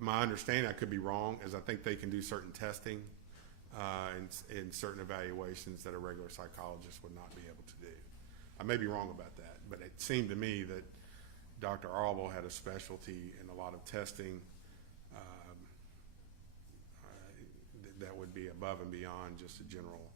My understanding, I could be wrong, is I think they can do certain testing and certain evaluations that a regular psychologist would not be able to do. I may be wrong about that, but it seemed to me that Dr. Auble had a specialty in a lot of testing that would be above and beyond just a general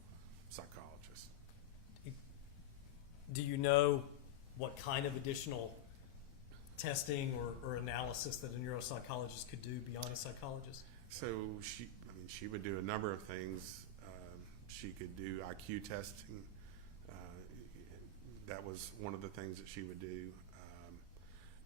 psychologist. Do you know what kind of additional testing or analysis that a neuropsychologist could do beyond a psychologist? So she would do a number of things. She could do IQ testing. That was one of the things that she would do.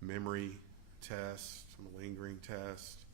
Memory test, malingering test.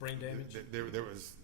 Brain damage? There was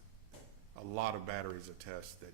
a lot of batteries of tests that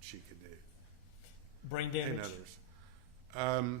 she could do. Brain damage? And others.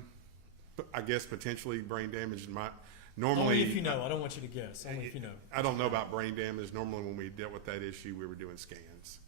But I guess potentially brain damage. Normally, only if you know. I don't want you to guess. Only if you know. I don't know about brain damage. Normally, when we dealt with that issue, we were doing scans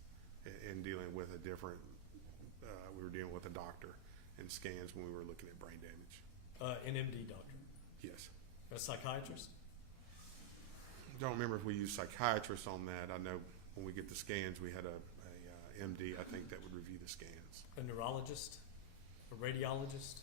and dealing with a different. We were dealing with a doctor and scans when we were looking at brain damage. An MD doctor? Yes. A psychiatrist? Don't remember if we used psychiatrists on that. I know when we get the scans, we had a MD, I think, that would review the scans. A neurologist? A radiologist?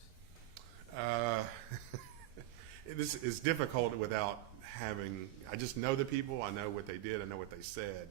This is difficult without having. I just know the people. I know what they did. I know what they said.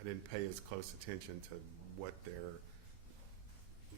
I didn't pay as close attention to what their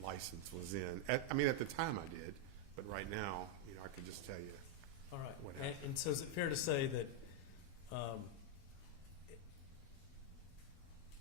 license was in. At the time I did, but right now, I could just tell you. All right. What And so is it fair to say that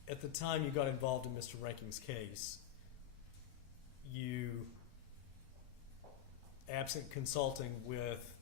at the time you got involved in Mr. Reinking's case, you, absent consulting with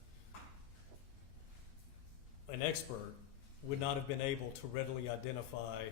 an expert, would not have been able to readily identify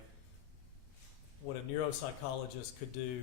what a neuropsychologist could do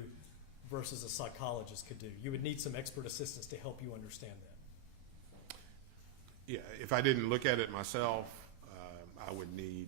versus a psychologist could do? You would need some expert assistance to help you understand that. Yeah, if I didn't look at it myself, I would need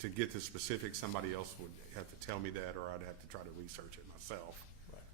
to get the specifics. Somebody else would have to tell me that, or I'd have to try to research it myself. Right.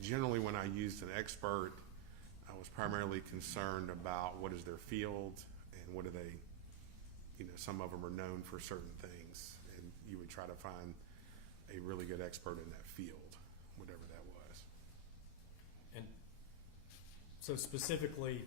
Generally when I used an expert, I was primarily concerned about what is their field and what do they, some of them are known for certain things, and you would try to find a really good expert in that field, whatever that was. And so specifically,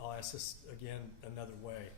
I'll ask this again another way.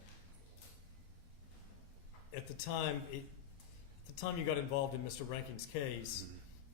At the time you got involved in Mr. Reinking's case,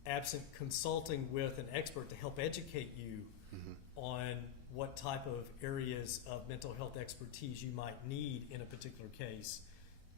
absent consulting with an expert to help educate you on what type of areas of mental health expertise you might need in a particular case,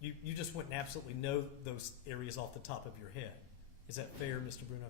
you just wouldn't absolutely know those areas off the top of your head. Is that fair, Mr. Bruno?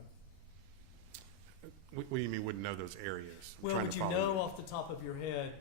What do you mean wouldn't know those areas? Well, would you know off the top of your head,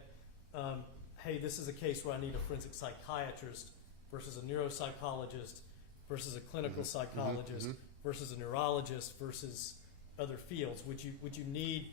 hey, this is a case where I need a forensic psychiatrist versus a neuropsychologist versus a clinical psychologist versus a neurologist versus other fields? Would you need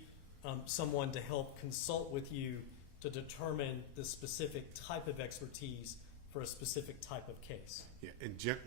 someone to help consult with you to determine the specific type of expertise for a specific type of case? Yeah, in general,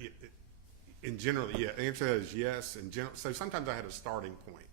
yeah. The answer to that is yes. In general, so sometimes I had a starting point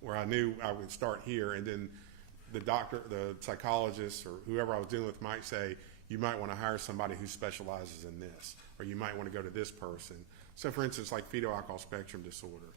where I knew I would start here, and then the doctor, the psychologist, or whoever I was dealing with might say, you might want to hire somebody who specializes in this, or you might want to go to this person. So for instance, like fetal alcohol spectrum disorder,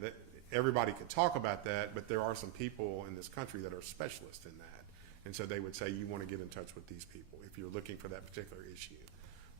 that everybody could talk about that, but there are some people in this country that are specialists in that. And so they would say, you want to get in touch with these people if you're looking for that particular issue,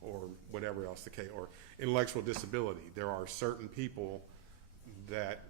or whatever else the case, or intellectual disability. There are certain people that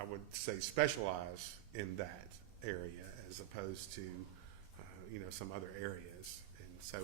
I would say specialize in that area as opposed to, some other areas. And so,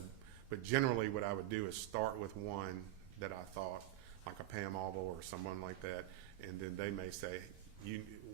but generally what I would do is start with one that I thought, like a Pam Albo or someone like that, and then they may say,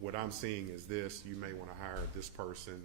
what I'm seeing is this, you may want to hire this person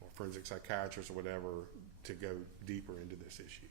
or forensic psychiatrist or whatever to go deeper into this issue.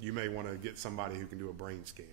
You may want to get somebody who can do a brain scan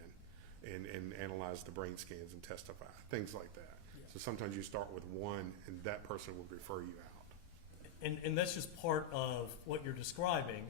and analyze the brain scans and testify, things like that. Yeah. So sometimes you start with one and that person will refer you out. And that's just part of what you're describing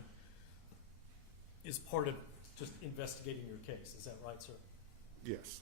is part of just investigating your case. Is that right, sir? Yes.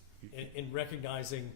And recognizing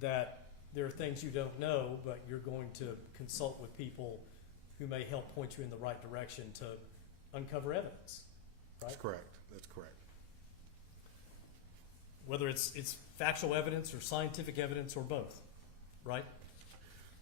that there are things you don't know, but you're going to consult with people who may help point you in the right direction to uncover evidence, right? That's correct. That's correct. Whether it's factual evidence or scientific evidence or both, right?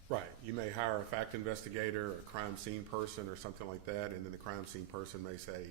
Right. You may hire a fact investigator or a crime scene person or something like that, and then the crime scene person may say,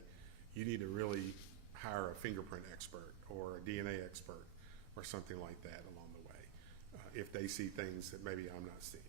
you need to really hire a fingerprint expert or a DNA expert or something like that along the way, if they see things that maybe I'm not seeing.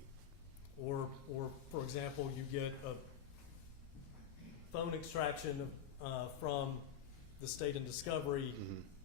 Or for example, you get a phone extraction from the state and discovery,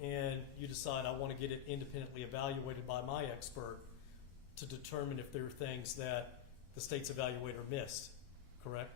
and you decide I want to get it independently evaluated by my expert to determine if there are things that the state's evaluator missed, correct?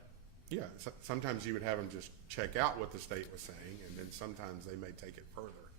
Yeah, sometimes you would have them just check out what the state was saying, and then sometimes they may take it further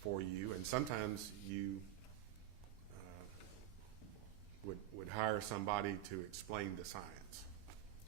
for you, and sometimes you would hire somebody to explain the science.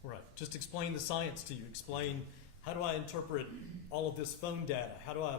Right. Just explain the science to you. Explain, how do I interpret all of this phone data? How do I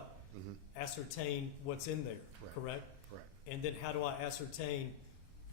ascertain what's in there, Right. correct? Right. And then how do I ascertain,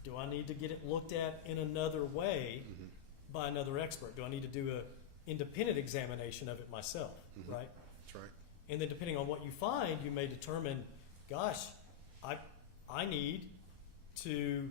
do I need to get it looked at in another way by another expert? Do I need to do a independent examination of it myself, right? That's right. And then depending on what you find, you may determine, gosh, I need to,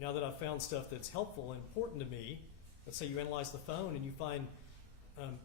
now that I've found stuff that's helpful and important to me, let's say you analyze the phone and you find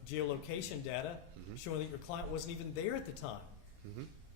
geolocation data showing that your client wasn't even there at the time.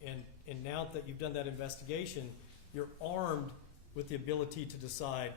And now that you've done that investigation, you're armed with the ability to decide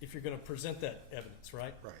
if you're going to present that evidence, right? Right.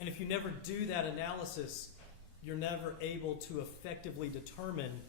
And if you never do that analysis, you're never able to effectively determine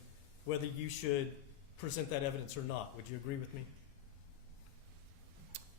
whether you should present that evidence or not. Would you agree with me?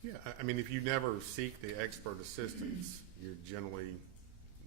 Yeah, I mean, if you never seek the expert assistance, you're generally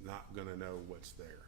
not going to know what's there.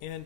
And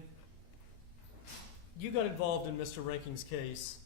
you got involved in Mr. Reinking's case,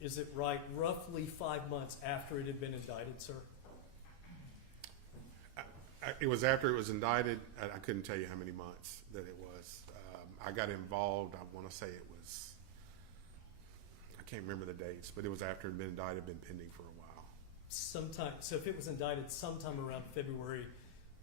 is it right, roughly 5 months after it had been indicted, sir? It was after it was indicted. I couldn't tell you how many months that it was. I got involved, I want to say it was, I can't remember the dates, but it was after it had been indicted, been pending for a while. Sometime, so if it was indicted sometime around February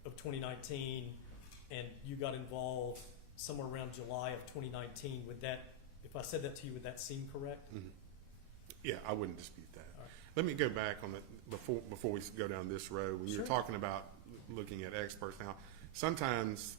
of 2019 and you got involved somewhere around July of 2019, would that, if I said that to you, would that seem correct? Yeah, I wouldn't dispute that. All right. Let me go back on the before we go down this road. When Sure. you're talking about looking at experts now, sometimes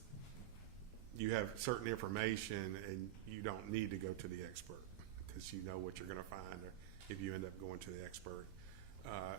you have certain information and you don't need to go to the expert because you know what you're going to find, or if you end up going to the expert.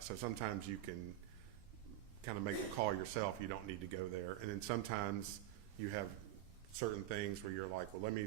So sometimes you can kind of make the call yourself. You don't need to go there. And then sometimes you have certain things where you're like, well, let me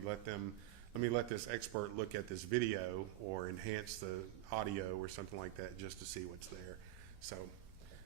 let this expert look at this video or enhance the audio or something like that just to see what's there. So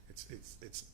it's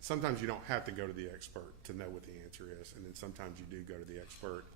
sometimes you don't have to go to the expert to know what the answer is, and then sometimes you do go to the expert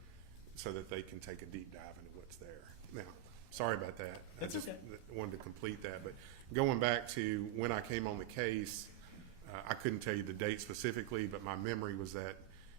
so that they can take a deep dive into what's there. Now, sorry about that. That's I just okay. wanted to complete that. But going back to when I came on the case, I couldn't tell you the date specifically, but my memory was that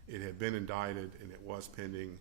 it had been indicted and it was pending.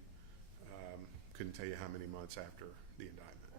Couldn't tell you how many months after the indictment.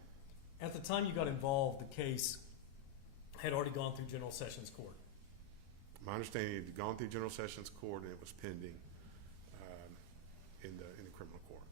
At the time you got involved, the case had already gone through General Sessions Court. My understanding, it had gone through General Sessions Court and it was pending in the criminal court.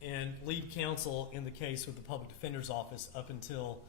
And lead counsel in the case with the Public Defender's Office up until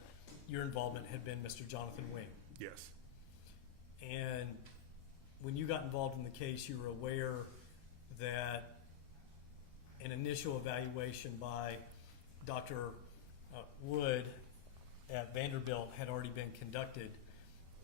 your involvement had been Mr. Jonathan Wing. Yes. And when you got involved in the case, you were aware that an initial evaluation by Dr. Wood at Vanderbilt had already been conducted,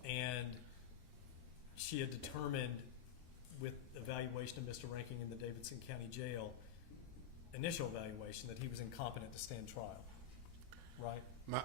and she had determined with evaluation of Mr. Reinking in the Davidson County Jail initial evaluation that he was incompetent to stand trial, right?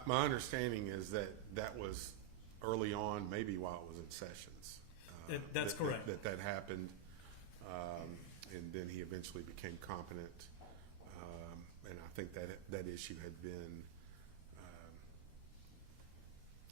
My understanding is that that was early on, maybe while it was in sessions. That's correct. That happened, and then he eventually became competent. And I think that issue had been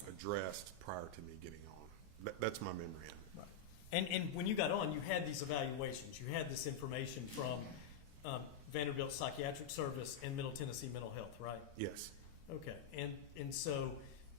addressed prior to me getting on. That's my memory of it. Right. And when you got on, you had these evaluations. You had this information from Vanderbilt Psychiatric Service and Middle Tennessee Mental Health, right? Yes. Okay. And so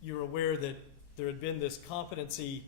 you're aware that there had been this competency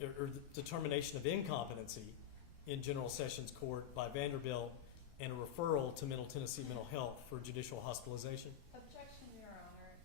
or determination of incompetency in General Sessions Court by Vanderbilt and a referral to Middle Tennessee Mental Health for judicial hospitalization? Objection, Your Honor.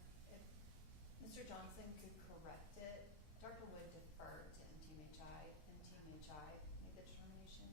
If Mr. Johnson could correct it, Dr. Wood deferred to NTMHI. NTMHI made the determination.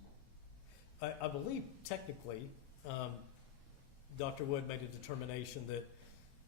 I believe technically, Dr. Wood made a determination that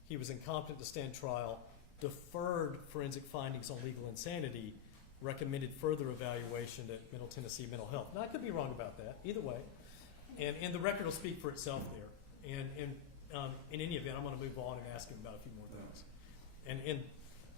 he was incompetent to stand trial, deferred forensic findings on legal insanity, recommended further evaluation at Middle Tennessee Mental Health. Now, I could be wrong about that, either way. And the record will speak for itself there. And in any event, I'm going to move on and ask him about a few more things. And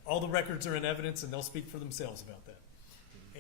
all the records are in evidence, and they'll speak for themselves about that.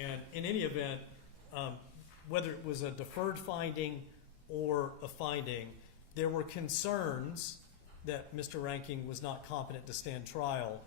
And in any event, whether it was a deferred finding or a finding, there were concerns that Mr. Reinking was not competent to stand trial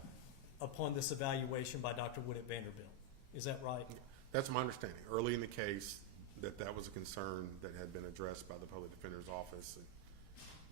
upon this evaluation by Dr. Wood at Vanderbilt. Is that right? That's my understanding. Early in the case, that was a concern that had been addressed by the Public Defender's Office, and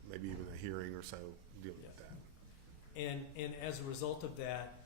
maybe even a hearing or so dealing with that. And as a result of that,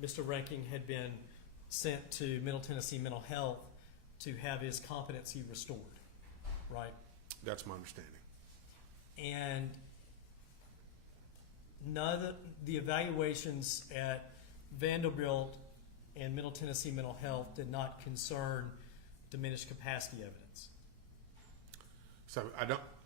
Mr. Reinking had been sent to Middle Tennessee Mental Health to have his competency restored, right? That's my understanding. And none of the evaluations at Vanderbilt and Middle Tennessee Mental Health did not concern diminished capacity evidence. So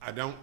I don't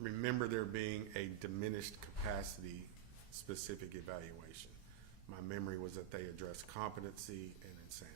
remember there being a diminished capacity specific evaluation. My memory was that they addressed competency and insanity.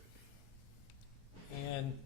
And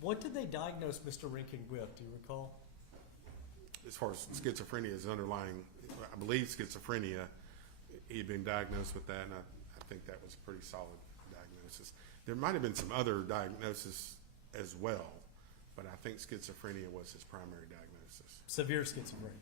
what did they diagnose Mr. Reinking with? Do you recall? As far as schizophrenia is underlying, I believe schizophrenia, he'd been diagnosed with that, and I think that was a pretty solid diagnosis. There might have been some other diagnosis as well, but I think schizophrenia was his primary diagnosis. Severe schizophrenia.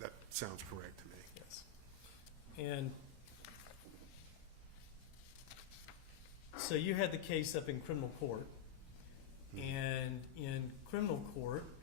That sounds correct to me. Yes. And so you had the case up in criminal court, and in criminal court,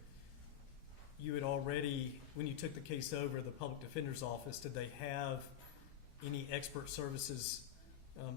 you had already, when you took the case over, the Public Defender's Office, did they have any expert services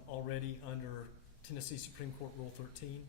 already under Tennessee Supreme Court Rule 13?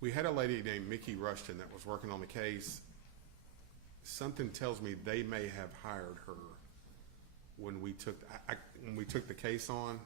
We had a lady named Mickey Rushton that was working on the case. Something tells me they may have hired her when we took the case on.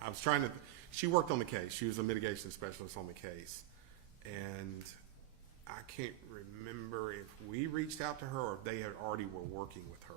I was trying to. She worked on the case. She was a mitigation specialist on the case, and I can't remember if we reached out to her or if they had already were working with her,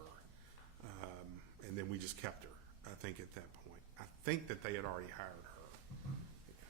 and then we just kept her. I think at that point, I think that they had already hired her.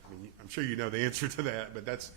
I mean, I'm sure you know the answer to that, but that's.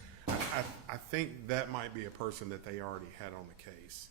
I think that might be a person that they already had on the case,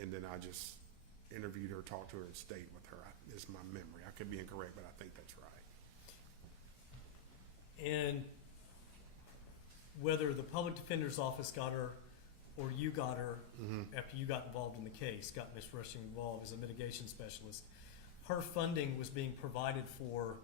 and then I just interviewed her, talked to her, and stayed with her. Is my memory. I could be incorrect, but I think that's right. And whether the Public Defender's Office got her or you got her after you got involved in the case, got Ms. Rushing involved as a mitigation specialist, her funding was being provided for,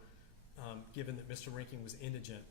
given that Mr. Reinking was indigent,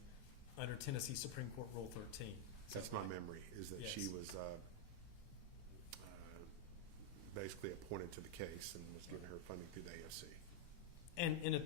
under Tennessee Supreme Court Rule 13. That's my memory, is that Yes. she was basically appointed to the case and was given her funding through the AFC. And in a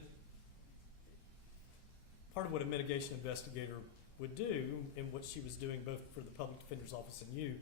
part of what a mitigation investigator would do, and what she was doing both for the Public Defender's Office and you,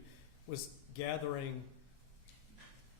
was gathering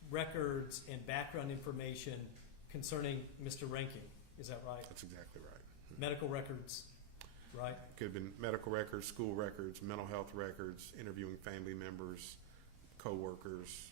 records and background information concerning Mr. Reinking. Is that right? That's exactly right. Medical records, right? Could have been medical records, school records, mental health records, interviewing family members, co-workers,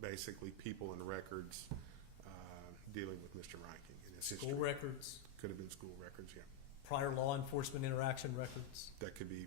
basically people and records dealing with Mr. Reinking and his history. School records, Could have been school records, yeah. prior law enforcement interaction records. That could be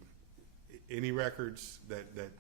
any records that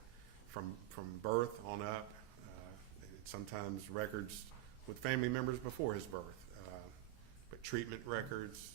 from birth on up. Sometimes records with family members before his birth, but treatment records,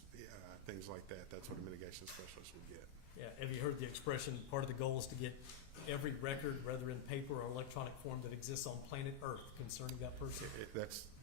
things like that. That's what a mitigation specialist would get. Yeah, have you heard the expression, part of the goal is to get every record, whether in paper or electronic form, that exists on planet Earth concerning that person?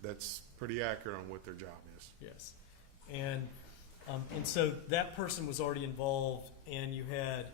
That's pretty accurate on what their job is. Yes. And so that person was already involved, and you had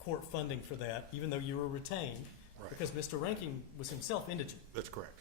court funding for that, even though you were retained, Right. because Mr. Reinking was himself indigent. That's correct.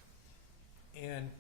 And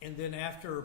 then after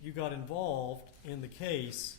you got involved in the case,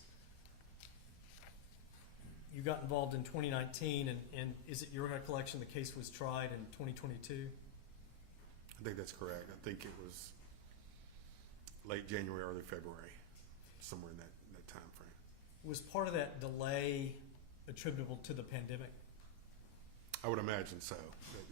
you got involved in 2019, and is it your recollection the case was tried in 2022? I think that's correct. I think it was late January, early February, somewhere in that time frame. Was part of that delay attributable to the pandemic? I would imagine so.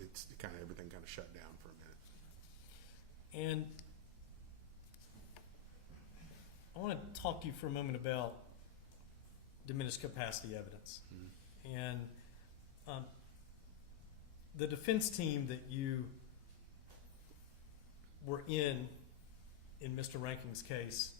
It's kind of everything kind of shut down for a minute. And I want to talk to you for a moment about diminished capacity evidence. Mm-hmm. And the defense team that you were in Mr. Reinking's case,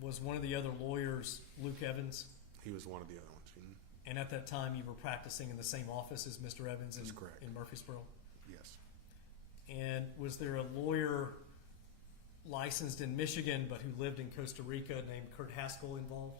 was one of the other lawyers Luke Evans? He was one of the other ones. Mm-hmm. And at that time you were practicing in the same office as Mr. Evans That's correct. in Murfreesboro? Yes. And was there a lawyer licensed in Michigan but who lived in Costa Rica named Kurt Haskell involved?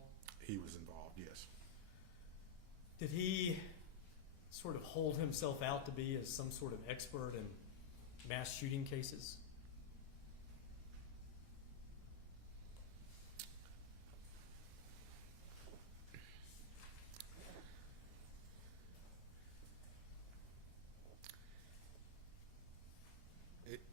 He was involved, yes. Did he sort of hold himself out to be as some sort of expert in mass shooting cases?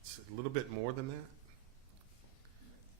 It's a little bit more than that.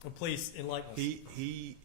Well, please enlighten us. He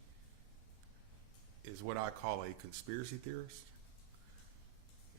is what I call a conspiracy theorist,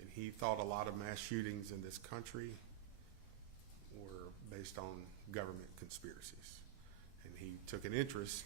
and he thought a lot of mass shootings in this country were based on government conspiracies, and he took an interest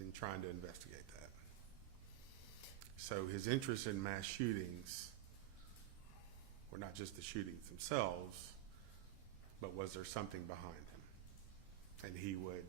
in trying to investigate that. So his interest in mass shootings were not just the shootings themselves, but was there something behind them? And he would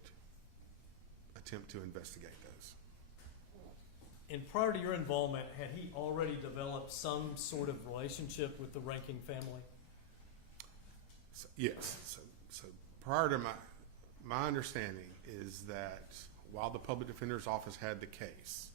attempt to investigate those. And prior to your involvement, had he already developed some sort of relationship with the Reinking family? So, yes. So prior to my understanding is that while the public defender's office had the case,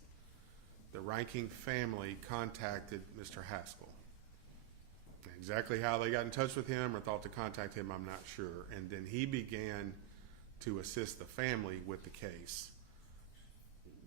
the Reinking family contacted Mr. Haskell. Exactly how they got in touch with him or thought to contact him, I'm not sure. And then he began to assist the family with the case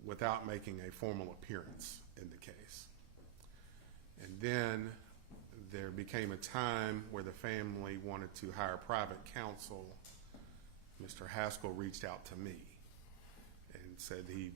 without making a formal appearance in the case. And then there became a time where the family wanted to hire private counsel. Mr. Haskell reached out to me and said he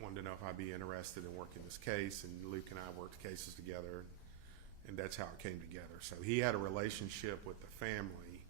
wanted to know if I'd be interested in working this case, and Luke and I worked cases together, and that's how it came together. So he had a relationship with the family,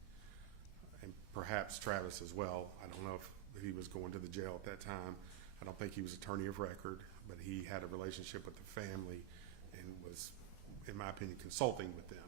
and perhaps Travis as well. I don't know if he was going to the jail at that time. I don't think he was attorney of record, but he had a relationship with the family and was, in my opinion, consulting with them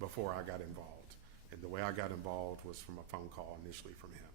before I got involved. And the way I got involved was from a phone call initially from him.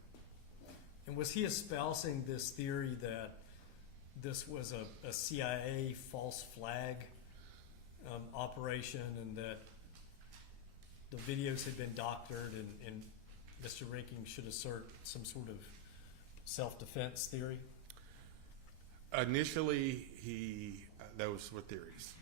And was he espousing this theory that this was a CIA false flag operation, and that the videos had been doctored, and Mr. Reinking should assert some sort of self-defense theory? Initially, those were theories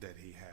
that he had.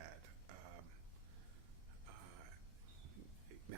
Now,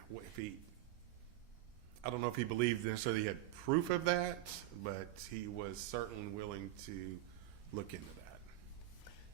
I don't know if he believed necessarily he had proof of that, but he was certainly willing to look into that.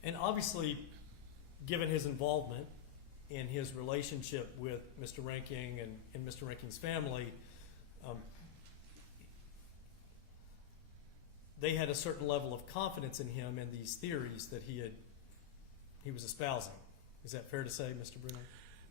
And obviously, given his involvement in his relationship with Mr. Reinking and Mr. Reinking's family, they had a certain level of confidence in him and these theories that he he was espousing. Is that fair to say, Mr. Bruno?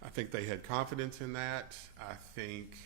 I think they had confidence in that. I think,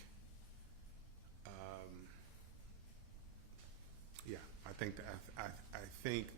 I think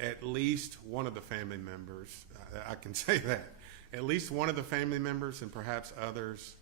at least one of the family members, I can say that, at least one of the family members and perhaps others,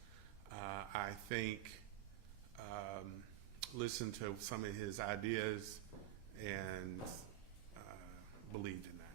I think, listened to some of his ideas and believed in that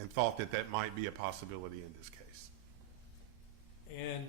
and thought that that might be a possibility in this case. And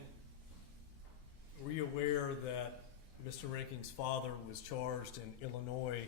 were you aware that Mr. Reinking's father was charged in Illinois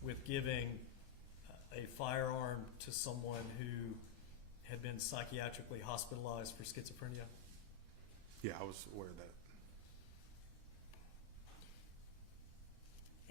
with giving a firearm to someone who had been psychiatrically hospitalized for schizophrenia? Yeah, I was aware of that.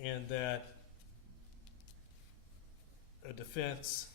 And that a defense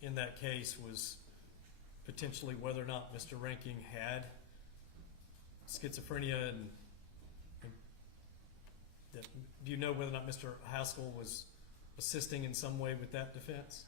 in that case was potentially whether or not Mr. Reinking had schizophrenia, and that, do you know whether or not Mr. Haskell was assisting in some way with that defense?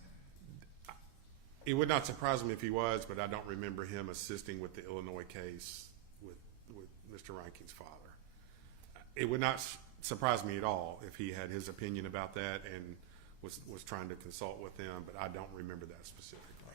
It would not surprise me if he was, but I don't remember him assisting with the Illinois case with Mr. Reinking's father. It would not surprise me at all if he had his opinion about that and was trying to consult with them, but I don't remember that specifically.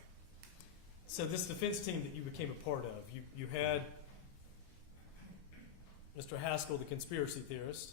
So this defense team that you became a part of, you had Mr. Haskell, the conspiracy theorist,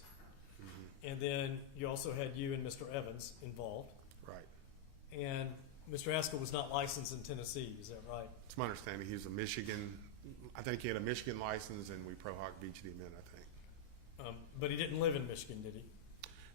and then you also had you and Mr. Evans involved. Right. And Mr. Haskell was not licensed in Tennessee, is that right? It's my understanding he was a Michigan, I think he had a Michigan license and we Pro Hoc Beached him in, I think. But he didn't live in Michigan, did he?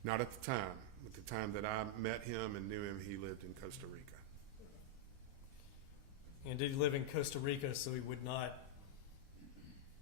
Not at the time. At the time that I met him and knew him, he lived in Costa Rica. And did he live in Costa Rica so he would not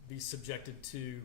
be subjected to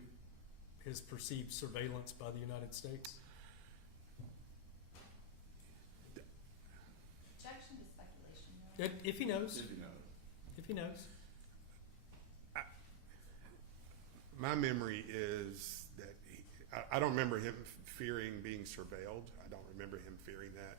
his perceived surveillance by the United States? Objection to speculation, no? If he knows. If you know. If he knows. My memory is that I don't remember him fearing being surveilled. I don't remember him fearing that.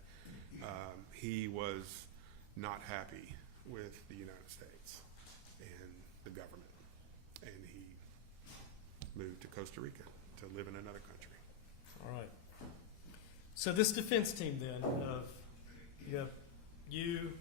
He was not happy with the United States and the government, and he moved to Costa Rica to live in another country. All right. So this defense team then of you have you,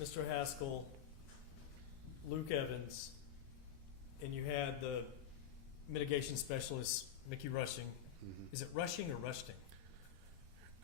Mr. Haskell, Luke Evans, and you had the mitigation specialist, Mickey Rushing. Mm-hmm. Is it Rushing or Rushting?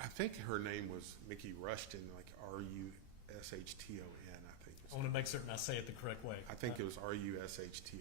I think her name was Mickey Rushton, like Rushton, I think. I want to make certain I say it the correct way. I think it was Rushton.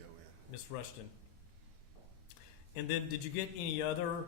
Miss Rushton. And then did you get any other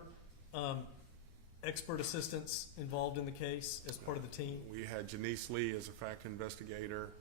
expert assistants involved in the case as part of the team? We had Janice Lee as a fact investigator,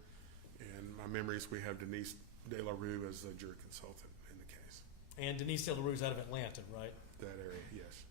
and my memories, we have Denise De La Rue as a jury consultant in the case. And Denise De La Rue's out of Atlanta, right? That area, yes.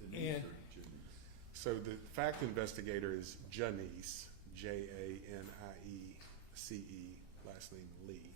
Denise And- or Janice? So the fact investigator is Janice, Janiece, last name Lee.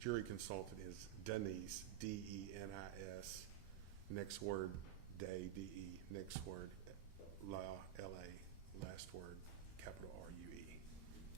Jury consultant is Denise, Denis, next word Day, De, next word La, La, last word capital Rue.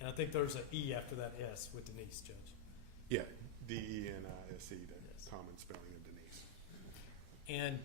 And I think there's an E after that S with Denise, Judge. Yeah, Denise, the Yes. common spelling of Denise. And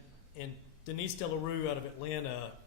Denise De La Rue out of Atlanta,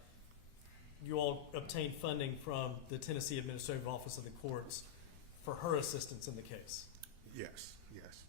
you all obtained funding from the Tennessee Administrative Office of the Courts for her assistance in the case. Yes, yes.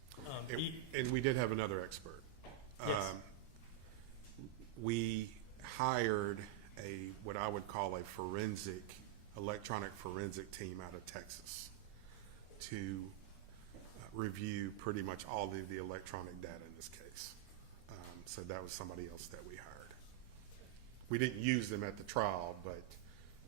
And, And we did have another expert. Yes. We hired what I would call a electronic forensic team out of Texas to review pretty much all of the electronic data in this case. So that was somebody else that we hired. We didn't use them at the trial, but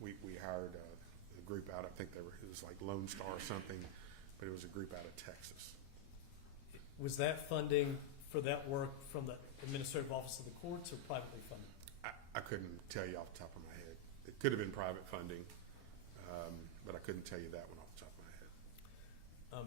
we hired a group out. I think it was like Lone Star or something, but it was a group out of Texas. was that funding for that work from the Administrative Office of the Courts or privately funded? I couldn't tell you off the top of my head. It could have been private funding, but I couldn't tell you that one off the top of my head.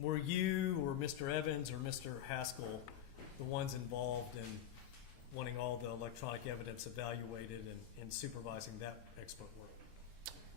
Were you or Mr. Evans or Mr. Haskell the ones involved in wanting all the electronic evidence evaluated and supervising that expert work?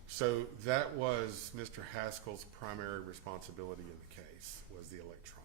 So that was Mr. Haskell's primary responsibility in the case, was the electronics.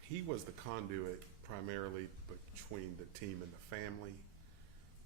He was the conduit primarily between the team and the family.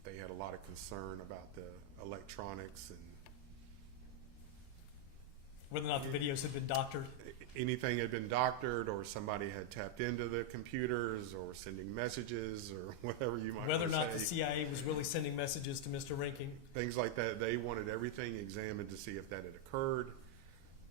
They had a lot of concern about the electronics and Whether or not the videos had been doctored? anything had been doctored, or somebody had tapped into the computers, or sending messages, or whatever you might Whether or wanna not the say. CIA was really sending messages to Mr. Reinking? Things like that. They wanted everything examined to see if that had occurred.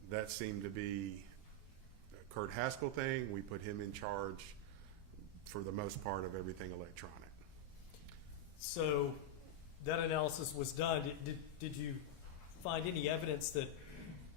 That seemed to be a Kurt Haskell thing. We put him in charge for the most part of everything electronic. So that analysis was done. Did you find any evidence that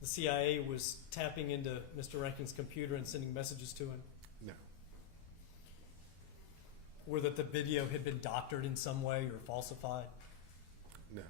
the CIA was tapping into Mr. Ranking's computer and sending messages to him? No. Or that the video had been doctored in some way or falsified? No.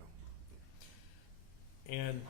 And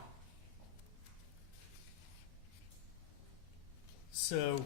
so,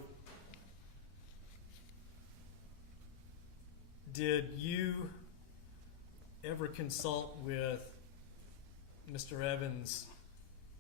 did you ever consult with Mr. Evans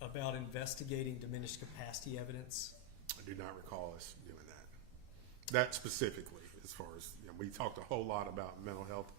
about investigating diminished capacity evidence? I do not recall us doing that. That specifically, as far as, we talked a whole lot about mental health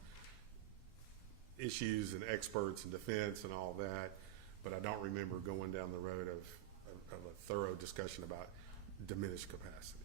issues and experts and defense and all that, but I don't remember going down the road of a thorough discussion about diminished capacity.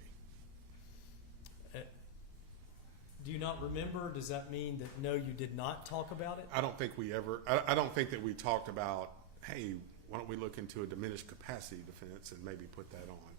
Do you not remember? Does that mean that no, you did not talk about it? I don't think we ever, I don't think that we talked about, hey, why don't we look into a diminished capacity defense and maybe put that on.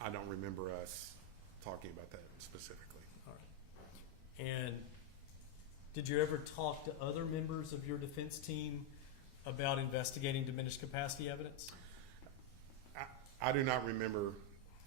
I don't remember us talking about that specifically. All right. And did you ever talk to other members of your defense team about investigating diminished capacity evidence? I do not remember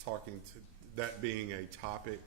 talking to that being a topic.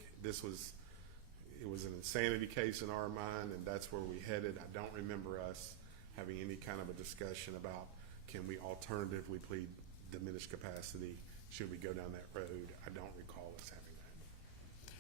It was an insanity case in our mind, and that's where we headed. I don't remember us having any kind of a discussion about, can we alternatively plead diminished capacity? Should we go down that road? I don't recall us having that.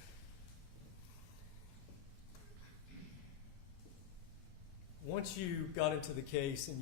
Once you got into the case and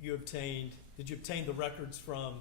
you obtained, did you obtain the records from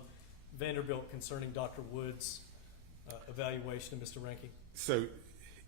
Vanderbilt concerning Dr. Wood's evaluation of Mr. Reinking? So,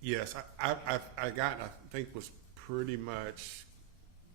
yes, I got, I think, was pretty much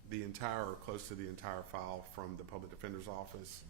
the entire, or close to the entire file from the public defender's office,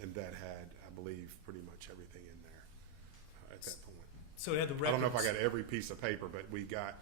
and that had, I believe, pretty much everything in there at that point. So it had the records. I don't know if I got every piece of paper, but we got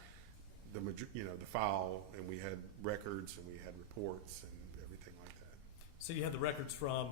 the file, and we had records, and we had reports, and everything like that. So you had the records from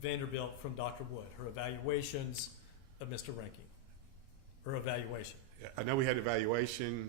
Vanderbilt from Dr. Wood, her evaluations of Mr. Reinking, her evaluation. Yeah, I know we had evaluation.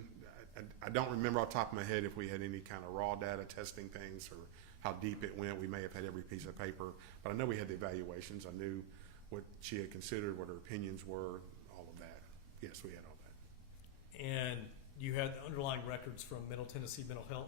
I don't remember off the top of my head if we had any kind of raw data testing things or how deep it went. We may have had every piece of paper, but I know we had the evaluations. I knew what she had considered, what her opinions were, all of that. Yes, we had all that. And you had the underlying records from Middle Tennessee Mental Health?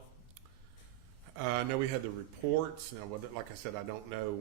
I know we had the reports. Now, whether, like I said, I don't know.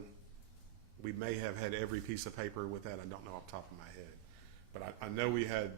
We may have had every piece of paper with that. I don't know off the top of my head. But I know we had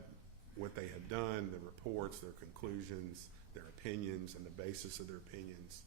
what they had done, the reports, their conclusions, their opinions, and the basis of their opinions.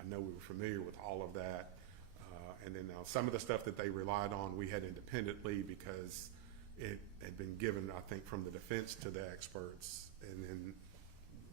I know we were familiar with all of that. And then now some of the stuff that they relied on, we had independently because it had been given, I think, from the defense to the experts. And then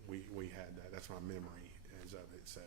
we had that. That's my memory as of it. So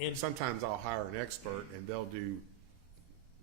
And sometimes I'll hire an expert and they'll do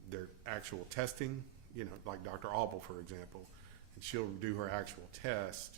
their actual testing, like Dr. Auble, for example, and she'll do her actual test,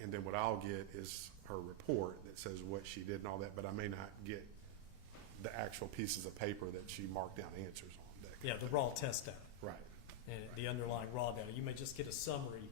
and then what I'll get is her report that says what she did and all that, but I may not get the actual pieces of paper that she marked down answers on. yeah, the raw test data Right. and the underlying raw data. You may just get a summary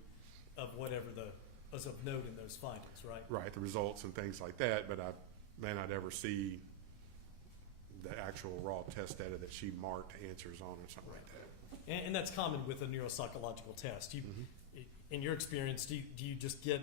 of whatever was of note in those findings, right? Right, the results and things like that, but I may not ever see the actual raw test data that she marked answers on or something like that. And that's common with a neuropsychological test. In your experience, do you just get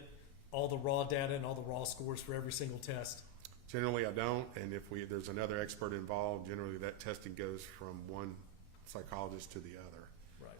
all the raw data and all the raw scores for every single test? Generally, I don't, and if there's another expert involved, generally that testing goes from one psychologist to the other. Right.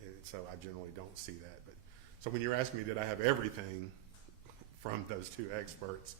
And so I generally don't see that. But so when you're asking me, did I have everything from those two experts?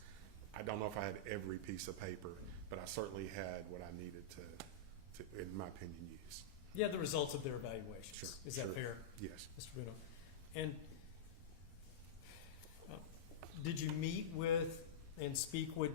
I don't know if I had every piece of paper. but I certainly had what I needed to in my opinion, use. Yeah, the results of their evaluations. Sure, Is that sure. fair, Yes. Mr. Bruno? And did you meet with and speak with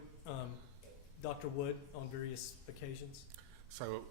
Dr. Wood on various occasions? So,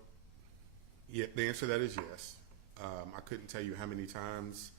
yeah, the answer to that is yes. I couldn't tell you how many times.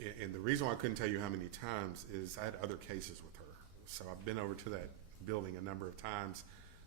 And the reason why I couldn't tell you how many times is I had other cases with her. So I've been over to that building a number of times,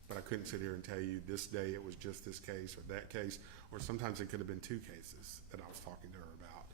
but I couldn't sit here and tell you this day it was just this case or that case, or sometimes it could have been two cases that I was talking to her about.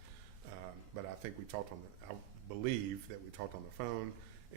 But I think we talked I believe that we talked on the phone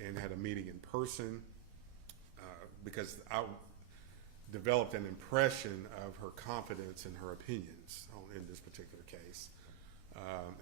and had a meeting in person because I developed an impression of her confidence in her opinions in this particular case.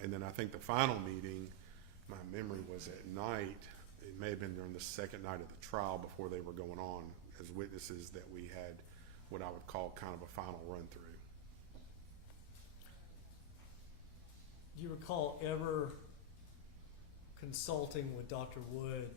And then I think the final meeting, my memory was at night. It may have been during the second night of the trial before they were going on as witnesses that we had what I would call kind of a final run through. Do you recall ever consulting with Dr. Wood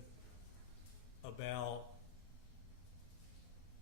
about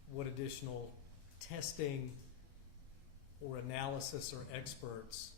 what additional testing or analysis or experts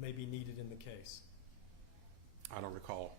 may be needed in the case? I don't recall.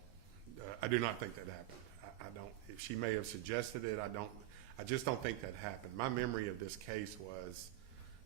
I do not think that happened. I don't. If she may have suggested it, I just don't think that happened. My memory of this case was,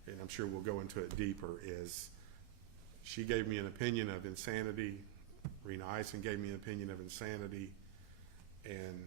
and I'm sure we'll go into it deeper, is she gave me an opinion of insanity. Rena Eisen gave me an opinion of insanity, and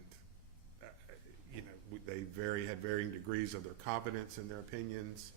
they had varying degrees of their confidence in their opinions,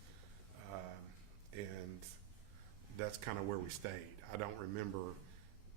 and that's kind of where we stayed. I don't remember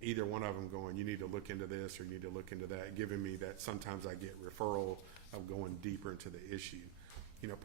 either one of them going, you need to look into this or you need to look into that, giving me that sometimes I get referral of going deeper into the issue.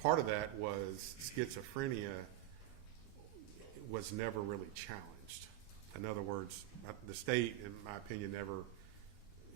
Part of that was schizophrenia was never really challenged. In other words, the state, in my opinion, never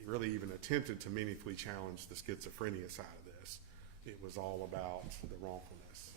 really even attempted to meaningfully challenge the schizophrenia side of this. It was all about the wrongfulness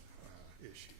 issue.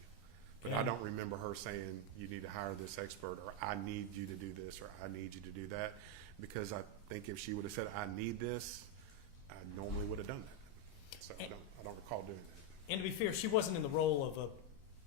But I don't remember her saying, you need to hire this expert, or I need you to do this, or I need you to do that. Because I think if she would have said, I need this, I normally would have done that. So I don't recall doing that. And to be fair, she wasn't in the role of a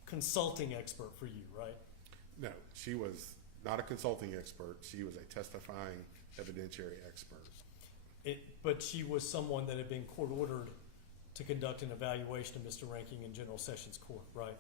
consulting expert for you, right? No, she was not a consulting expert. She was a testifying evidentiary expert. But she was someone that had been court ordered to conduct an evaluation of Mr. Reinking in General Sessions Court, right?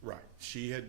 Right. She had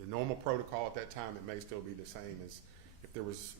the normal protocol at that time. It may still be the same as if there was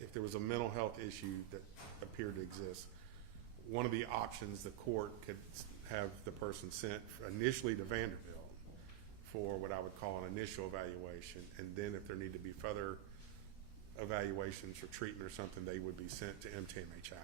if there was a mental health issue that appeared to exist. One of the options, the court could have the person sent initially to Vanderbilt for what I would call an initial evaluation, and then if there need to be further evaluations or treatment or something, they would be sent to MTMHI,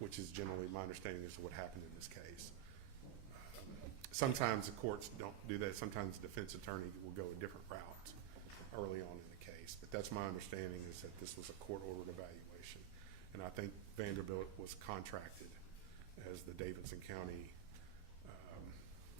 which is generally my understanding is what happened in this case. Sometimes the courts don't do that. Sometimes the defense attorney will go a different route early on in the case. But that's my understanding, is that this was a court-ordered evaluation. And I think Vanderbilt was contracted as the Davidson County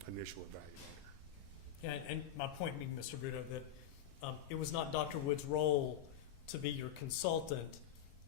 initial evaluator. Yeah, and my point being, Mr. Bruno, that it was not Dr. Wood's role to be your consultant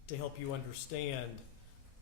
to help you understand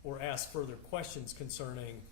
or ask further questions concerning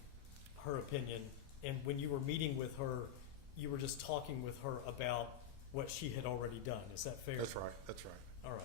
her opinion. And when you were meeting with her, you were just talking with her about what she had already done. Is that fair? That's right. That's right. All right.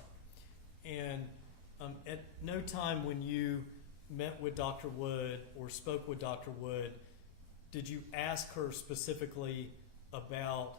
And at no time when you met with Dr. Wood or spoke with Dr. Wood, did you ask her specifically about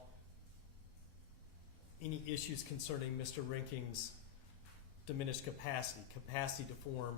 any issues concerning Mr. Reinking's diminished capacity to form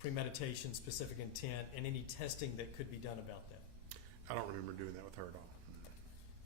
premeditation, specific intent, and any testing that could be done about that? I don't remember doing that with her at all.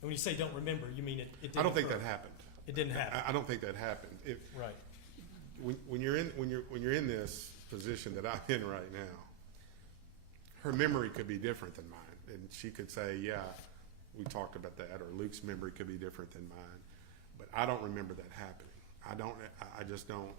And when you say don't remember, you mean it didn't I don't think occur. that happened. It didn't happen. I don't think that happened. Right. When you're in this position that I'm in right now, her memory could be different than mine, and she could say, "Yeah, we talked about that," or Luke's memory could be different than mine, but I don't remember that happening. I just don't.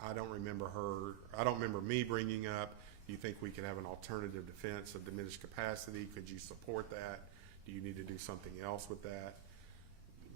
I don't remember her. I don't remember me bringing up, do you think we could have an alternative defense of diminished capacity? Could you support that? Do you need to do something else with that?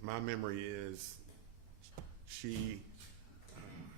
My memory is she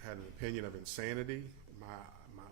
had an opinion of insanity,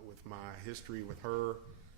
with my history with her,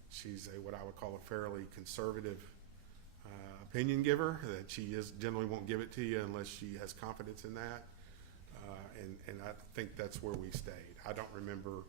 she's what I would call a fairly conservative opinion giver, that she generally won't give it to you unless she has confidence in that. And I think that's where we stayed. I don't remember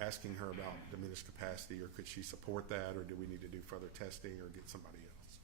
asking her about diminished capacity, or could she support that, or do we need to do further testing or get somebody else?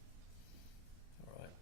All right.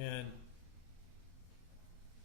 And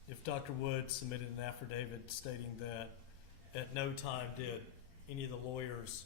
if Dr. Wood submitted an affidavit stating that at no time did any of the lawyers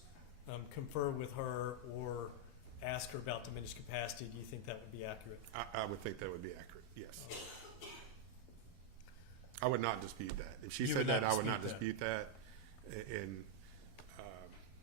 confer with her or ask her about diminished capacity, do you think that would be accurate? I would think that would be accurate, yes. I would not dispute that. If she You said would that, not I would not dispute dispute that. And,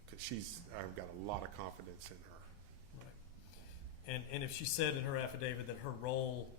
'cause I've got a lot of confidence in her. Right. And if she said in her affidavit that her role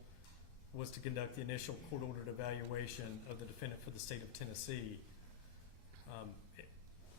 was to conduct the initial court-ordered evaluation of the defendant for the state of Tennessee,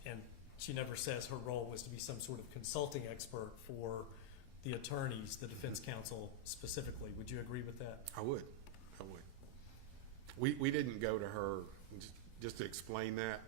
and she never says her role was to be some sort of consulting expert for the attorneys, the defense counsel specifically, would you agree with that? I would. We didn't go to her, just to explain that.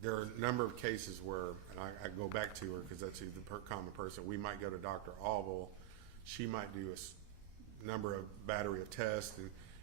There are a number of cases where, and I go back to her because that's the common person, we might go to Dr. Alville, she might do a number of battery of tests,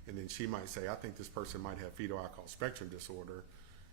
and then she might say, I think this person might have fetal alcohol spectrum disorder,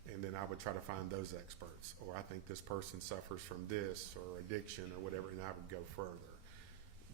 and then I would try to find those experts. Or I think this person suffers from this, or addiction, or whatever, and I would go further.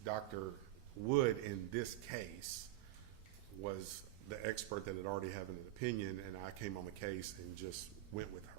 Dr. Wood, in this case, was the expert that had already had an opinion, and I came on the case and just went with her.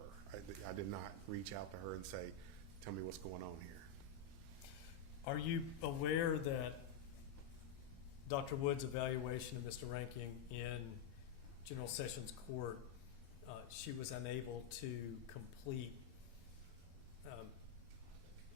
I did not reach out to her and say, tell me what's going on here. Are you aware that Dr. Wood's evaluation of Mr. Reinking in General Sessions Court, she was unable to complete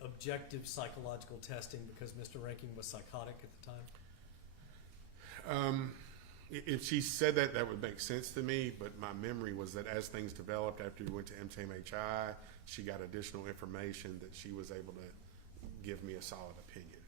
objective psychological testing because Mr. Reinking was psychotic at the time? If she said that, that would make sense to me, but my memory was that as things developed after we went to MTMHI, she got additional information that she was able to give me a solid opinion.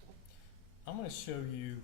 I'm going to show you,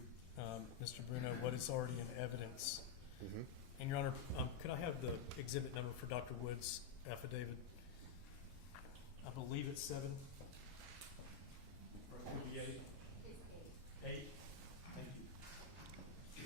Mr. Bruno, what is already in evidence. Mm-hmm. And Your Honor, could I have the exhibit number for Dr. Wood's affidavit? I believe it's 7. Or it could be 8. 8. Thank you.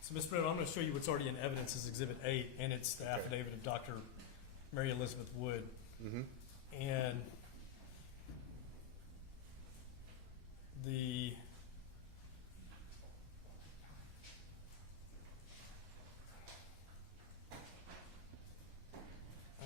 So, Ms. Bruno, I'm going to show you what's already in evidence as Exhibit 8, and it's the affidavit of Dr. Mary Elizabeth Wood. Mm-hmm. And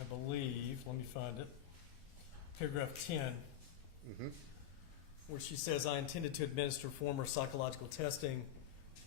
I believe, let me find it, paragraph 10, Mm-hmm. where she says, I intended to administer former psychological testing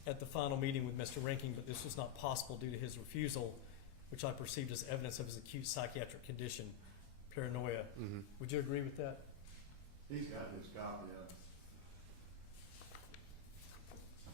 at the final meeting with Mr. Reinking, but this was not possible due to his refusal, which I perceived as evidence of his acute psychiatric condition, paranoia. Mm-hmm. Would you agree with that? He's got his copy of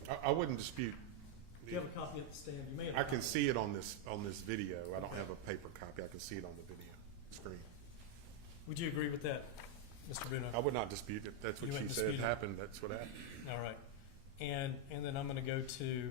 it. I wouldn't dispute. Do you have a copy at the stand? You may have. I can see it on this video. I don't have a paper copy. I can see it on the video screen. Would you agree with that, Mr. Bruno? I would not dispute it. That's what You she wouldn't said dispute it? happened. That's what happened. All right. And then I'm going to go to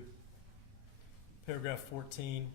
paragraph 14,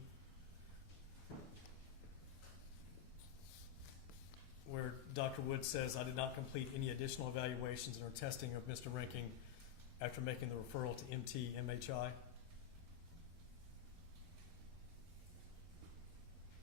where Dr. Wood says, I did not complete any additional evaluations or testing of Mr. Reinking after making the referral to MTMHI.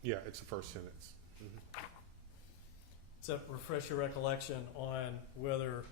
Yeah, it's the first sentence. Mm-hmm. So refresh your recollection on whether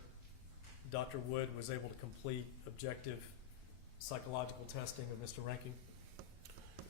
Dr. Wood was able to complete objective psychological testing of Mr. Reinking.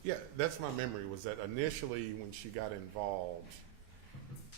Yeah, that's my memory, was that initially when she got involved,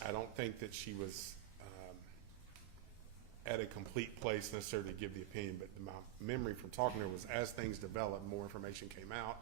I don't think that she was at a complete place necessarily to give the opinion, but my memory from talking to her was as things developed, more information came out,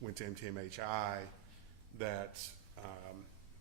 went to MTMHI, that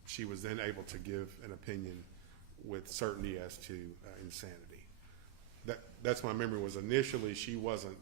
she was then able to give an opinion with certainty as to insanity. That's my memory, was initially she wasn't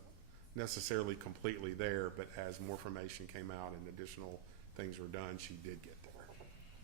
necessarily completely there, but as more information came out and additional things were done, she did get there.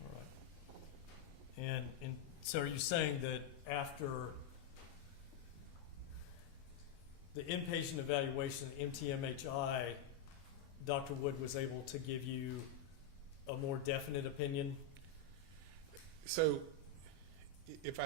All right. And so are you saying that after the inpatient evaluation at MTMHI, Dr. Wood was able to give you a more definite opinion? So, if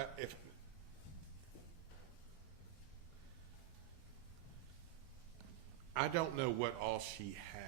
I don't know what all she had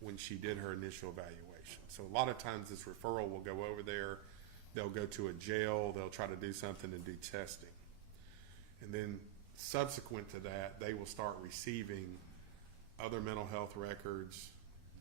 when she did her initial evaluation. So a lot of times this referral will go over there, they'll go to a jail, they'll try to do something and do testing. And then subsequent to that, they will start receiving other mental health records,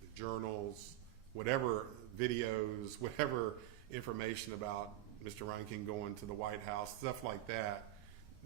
the journals, whatever videos, whatever information about Mr. Reinking going to the White House, stuff like that,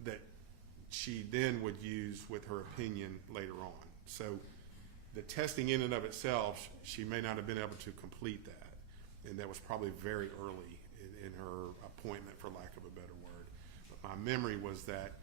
that she then would use with her opinion later on. So the testing in and of itself, she may not have been able to complete that. And that was probably very early in her appointment, for lack of a better word. But my memory was that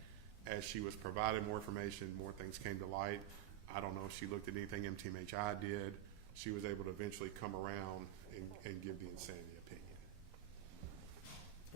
as she was provided more information, more things came to light. I don't know if she looked at anything MTMHI did. She was able to eventually come around and give the insanity opinion.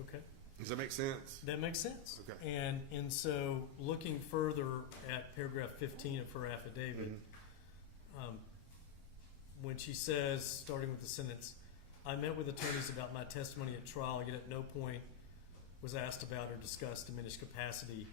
Okay. Does that make sense? That makes sense. Okay. And so looking further at paragraph 15 of her affidavit, when she says, starting with the sentence, I met with attorneys about my testimony at trial, yet at no point was asked about or discussed diminished capacity.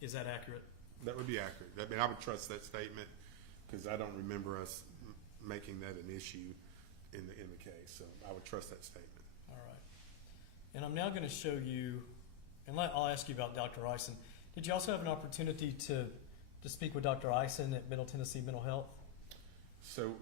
Is that accurate? That would be accurate. I mean, I would trust that statement because I don't remember us making that an issue in the case. So I would trust that statement. All right. And I'm now going to show you, and I'll ask you about Dr. Eisen. Did you also have an opportunity to speak with Dr. Eisen at Middle Tennessee Mental Health? So,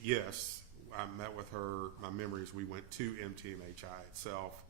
yes, I met with her. My memory is we went to MTMHI itself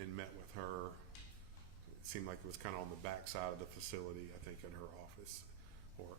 and met with her. It seemed like it was kind of on the back side of the facility, I think, in her office.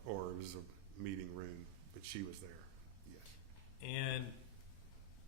Or it was a meeting room, but she was there, yes. And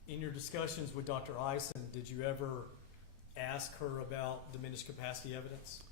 in your discussions with Dr. Eisen, did you ever ask her about diminished capacity evidence?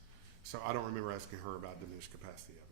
So I don't remember asking her about diminished capacity evidence.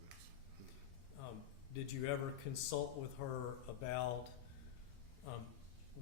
Did you ever consult with her about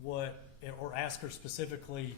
or ask her specifically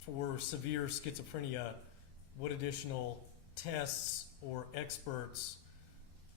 for severe schizophrenia, what additional tests or experts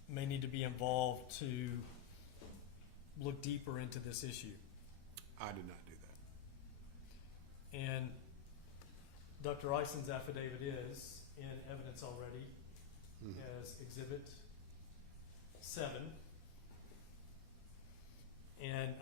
may need to be involved to look deeper into this issue? I did not do that. And Dr. Eisen's affidavit is in evidence already as Exhibit 7. And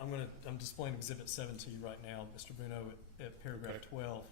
I'm displaying Exhibit 7 to you right now, Mr. Bruno, at paragraph 12.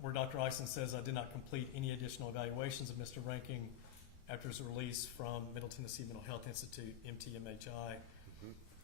Where Dr. Eisen says, I did not complete any additional evaluations of Mr. Reinking after his release from Middle Tennessee Mental Health Institute, MTMHI.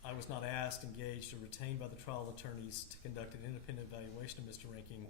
I was not asked, engaged, or retained by the trial attorneys to conduct an independent evaluation of Mr. Reinking,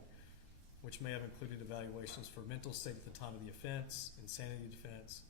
which may have included evaluations for mental state at the time of the offense, insanity defense,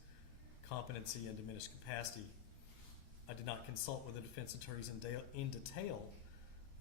competency, and diminished capacity. I did not consult with the defense attorneys in detail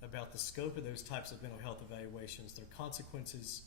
about the scope of those types of mental health evaluations, their consequences,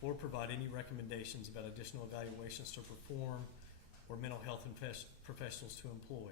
or provide any recommendations about additional evaluations to perform or mental health professionals to employ,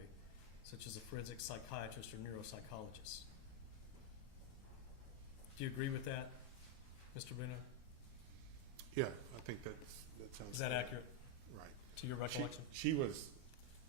such as a forensic psychiatrist or neuropsychologist. Do you agree with that, Mr. Bruno? Yeah, I think that sounds Is that good. accurate Right. to your recollection? She was,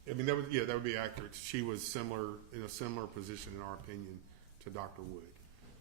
I mean, that would be accurate. She was in a similar position, in our opinion, to Dr. Wood,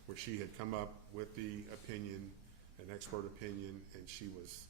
where she had come up with the opinion, an expert opinion, and she was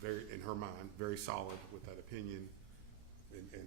very, in her mind, very solid with that opinion, and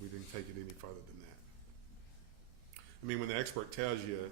we didn't take it any further than that. I mean, when the expert tells you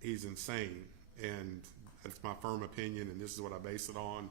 he's insane, and it's my firm opinion, and this is what I base it on,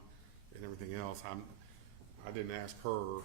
and everything else, I didn't ask her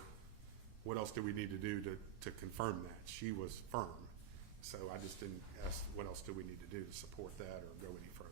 what else do we need to do to confirm that. She was firm, so I just didn't ask what else do we need to do to support that or go any further.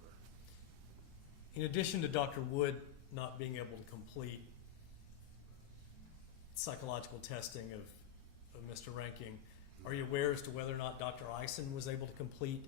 In addition to Dr. Wood not being able to complete psychological testing of Mr. Reinking, are you aware as to whether or not Dr. Eisen was able to complete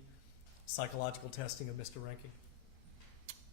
psychological testing of Mr. Reinking?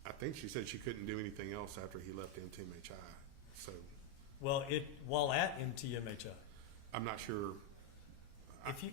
I think she said she couldn't do anything else after he left MTMHI, so Well, while at MTMHI. I'm not sure. If you,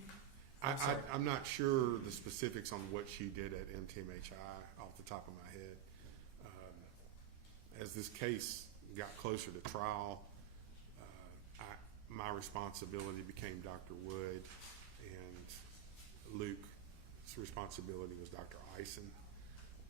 I'm sorry. I'm not sure the specifics on what she did at MTMHI off the top of my head. As this case got closer to trial, my responsibility became Dr. Wood and Luke responsibility was Dr. Eisen.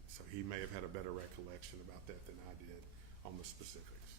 So he may have had a better recollection about that than I did on the specifics.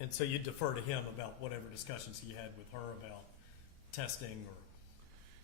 And so you defer to him about whatever discussions he had with her about testing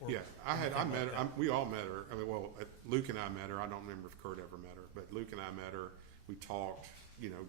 or Yeah, I anything met like her, that. we all met her. I mean, well, Luke and I met her. I don't remember if Kurt ever met her, but Luke and I met her. We talked,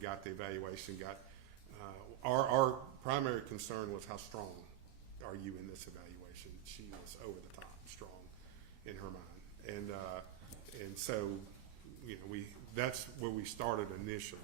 got the evaluation, our primary concern was how strong are you in this evaluation? She was over the top strong in her mind. And so, that's where we started initially.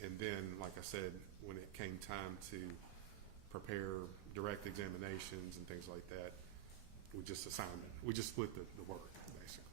And then, like I said, when it came time to prepare direct examinations and things like that, we just split the work, basically.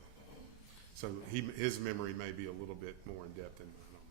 So his memory may be a little bit more in depth than mine on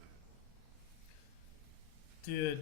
that.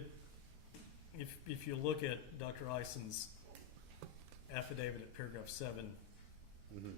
If you look at Dr. Eisen's affidavit at paragraph 7, Mm-hmm.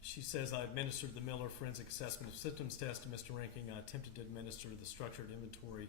she says, I administered the Miller Forensic Assessment of Symptoms test to Mr. Reinking. I attempted to administer the structured inventory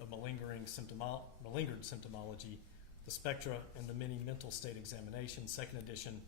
of malingered symptomology, the spectra, and the mini mental state examination. Second edition,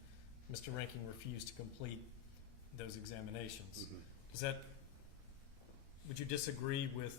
Mr. Reinking refused to complete those examinations. Mm-hmm. Would you disagree with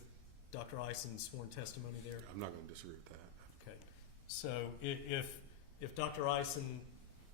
Dr. Eisen's sworn testimony there? I'm not going to disagree with that. Okay. So if Dr. Eisen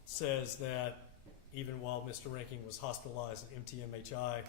says that even while Mr. Reinking was hospitalized at MTMHI,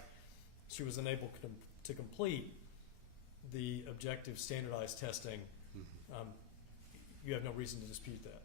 she was unable to complete the objective standardized testing, Mm-hmm. you have no reason to dispute that.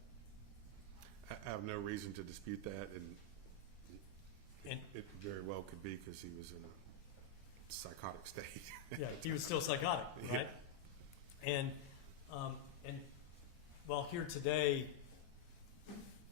I have no reason to dispute that, And it very well could be because he was in a psychotic state. yeah, he was still psychotic, right? And while here today,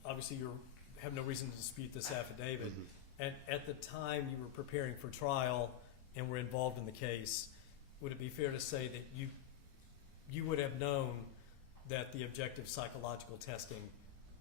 obviously you have no reason to dispute this affidavit. Mhm. And at the time you were preparing for trial and were involved in the case, would it be fair to say that you would have known that the objective psychological testing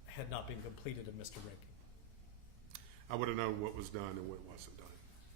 had not been completed of Mr. Reinking? I would have known what was done and what wasn't done.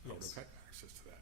I would Yes. have had access to that.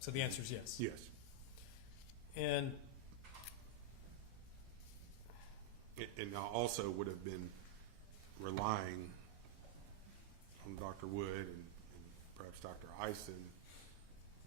So the answer is yes. Yes. And And I also would have been relying on Dr. Wood and perhaps Dr. Eisen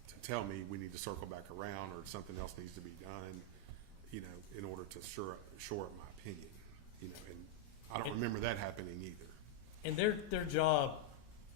to tell me we need to circle back around or something else needs to be done, in order to shore up my opinion, and I don't remember that happening either. And their job,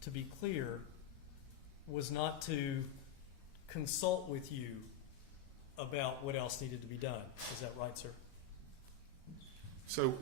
to be clear, was not to consult with you about what else needed to be done. Is that right, sir? So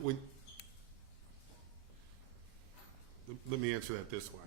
let me answer that this way.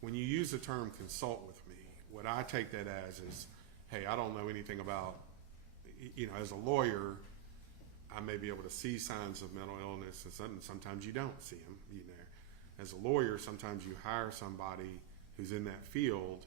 When you use the term consult with me, what I take that as is, hey, I don't know anything about, as a lawyer, I may be able to see signs of mental illness and sometimes you don't see them, As a lawyer, sometimes you hire somebody who's in that field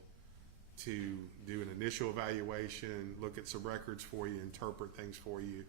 to do an initial evaluation, look at some records for you, interpret things for you,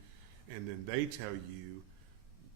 and then they tell you,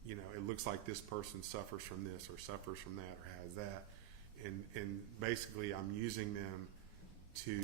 it looks like this person suffers from this or suffers from that or has that. And basically I'm using them to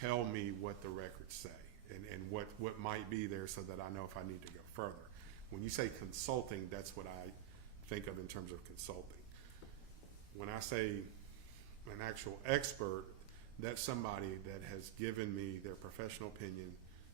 tell me what the records say and what might be there so that I know if I need to go further. When you say consulting, that's what I think of in terms of consulting. When I say an actual expert, that's somebody that has given me their professional opinion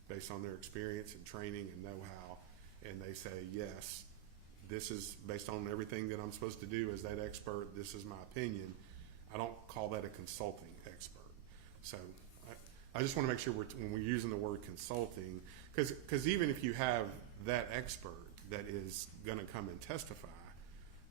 based on their experience and training and know-how, and they say, yes, this is based on everything that I'm supposed to do as that expert, this is my opinion. I don't call that a consulting expert. So I just want to make sure when we're using the word consulting, because even if you have that expert that is going to come and testify,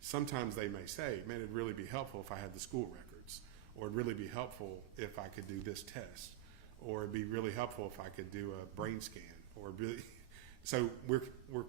sometimes they may say, man, it'd really be helpful if I had the school records, or it'd really be helpful if I could do this test, or it'd be really helpful if I could do a brain scan, or really. So we're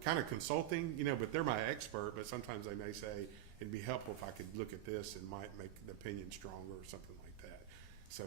kind of consulting, but they're my expert, but sometimes they may say it'd be helpful if I could look at this and might make the opinion stronger or something like that. So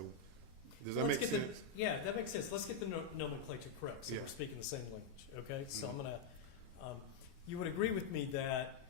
does that make sense? Yeah, that makes sense. Let's get the nomenclature correct so Yeah. we're speaking the same language, okay? So Mhm. I'm going to, you would agree with me that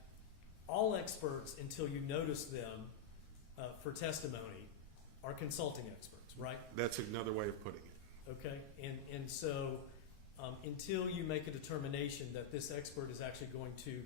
all experts, until you notice them for testimony, are consulting experts, right? That's another way of putting it. Okay, and so until you make a determination that this expert is actually going to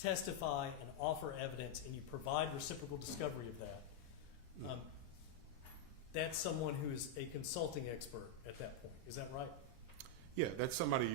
testify and offer evidence and you provide reciprocal discovery of that, that's someone who is a consulting expert at that point. Is that right? Yeah, that's somebody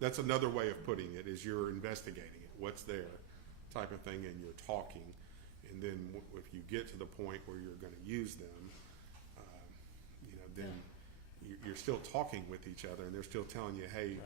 that's another way of putting it, is you're investigating it, what's there, type of thing, and you're talking. And then if you get to the point where you're going to use them, then you're still talking with each other, and they're still telling you, hey,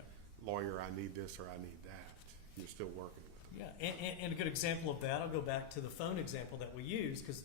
lawyer, I need this or I need that. You're still working with them. Yeah, and a good example of that, I'll go back to the phone example that we use, because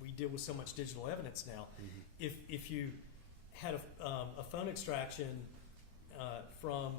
we deal with so much digital evidence now. If you had a phone extraction from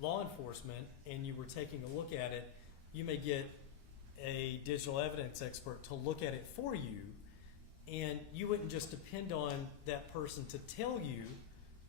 law enforcement and you were taking a look at it, you may get a digital evidence expert to look at it for you, and you wouldn't just depend on that person to tell you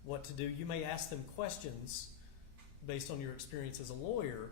what to do. You may ask them questions based on your experience as a lawyer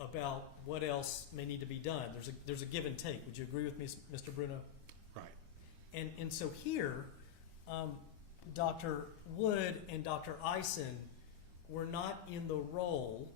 about what else may need to be done. There's a give and take. Would you agree with me, Mr. Bruno? Right. And so here, Dr. Wood and Dr. Eisen were not in the role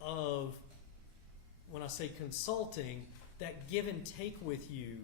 of, when I say consulting, that give and take with you,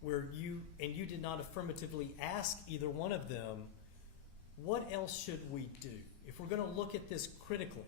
where you did not affirmatively ask either one of them, what else should we do? If we're going to look at this critically,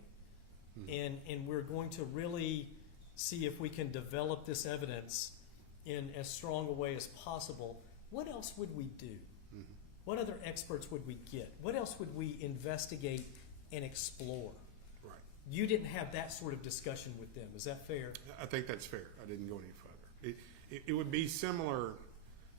and we're going to really see if we can develop this evidence in as strong a way as possible, what else would we do? What other experts would we get? What else would we investigate and explore? Right. You didn't have that sort of discussion with them. Is that fair? I think that's fair. I didn't go any further. It would be similar.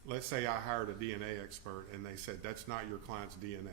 Let's say I hired a DNA expert and they said, that's not your client's DNA.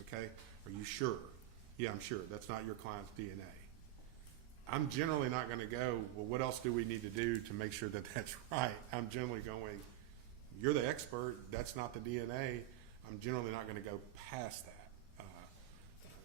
Okay? Are you sure? Yeah, I'm sure. That's not your client's DNA. I'm generally not going to go, well, what else do we need to do to make sure that that's right? I'm generally going, you're the expert. That's not the DNA. I'm generally not going to go past that.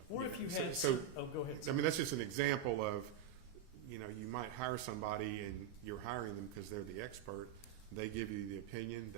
Or if you had, go ahead. I mean, that's just an example of, you might hire somebody and you're hiring them because they're the expert. They give you the opinion.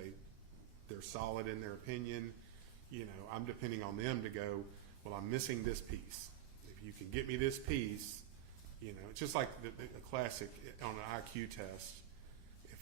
They're solid in their opinion. I'm depending on them to go, well, I'm missing this piece. If you can get me this piece, it's just like a classic on an IQ test.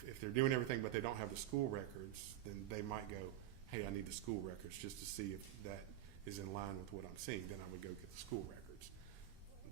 If they're doing everything but they don't have the school records, then they might go, hey, I need the school records just to see if that is in line with what I'm seeing. Then I would go get the school records.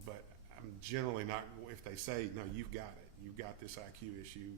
But I'm generally not, if they say, no, you've got it, you've got this IQ issue,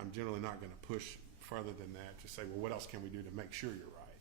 I'm generally not going to push further than that to say, well, what else can we do to make sure you're right?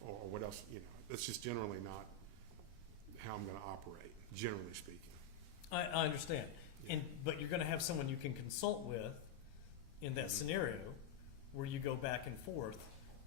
Or what else, that's just generally not how I'm going to operate, generally speaking. I understand. But you're going to have someone you can consult with in that scenario where you go back and forth.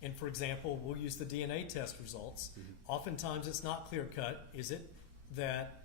And for example, we'll use the DNA test results. Oftentimes it's not clear cut, is it, that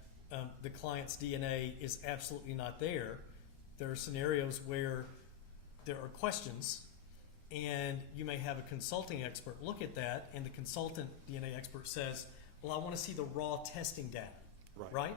the client's DNA is absolutely not there. There are scenarios where there are questions, and you may have a consulting expert look at that, and the consultant DNA expert says, well, I want to see the raw testing data, right?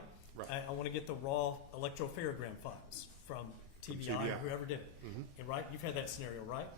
I want to get the raw electropharogram files from TBI or whoever did it. And right, you've had that scenario, right?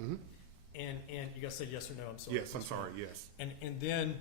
And you got to say yes or no. I'm sorry. Yes, I'm sorry. Yes. And then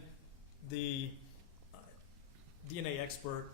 the DNA expert,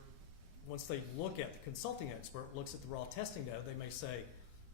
once they look at the consulting expert, looks at the raw testing data, they may say,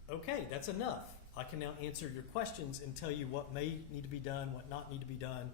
okay, that's enough. I can now answer your questions and tell you what may need to be done, what not need to be done.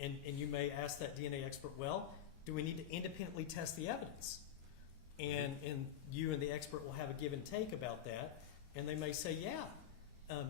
And you may ask that DNA expert, well, do we need to independently test the evidence? And you and the expert will have a give and take about that. And they may say, yeah,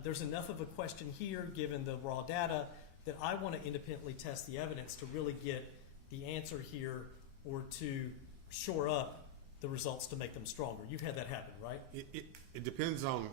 there's enough of a question here, given the raw data, that I want to independently test the evidence to really get the answer here, or to shore up the results to make them stronger. You've had that happen, right? It depends on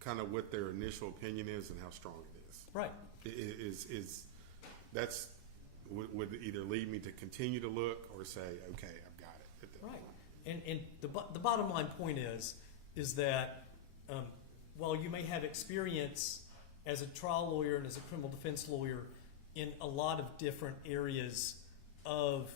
kind of what their initial opinion is and how strong it is. Right. That's would either lead me to continue to look or say, okay, I've got it. Right. And the bottom line point is that while you may have experience as a trial lawyer and as a criminal defense lawyer in a lot of different areas of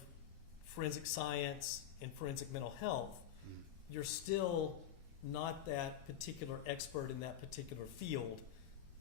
forensic science and forensic mental health, you're still not that particular expert in that particular field,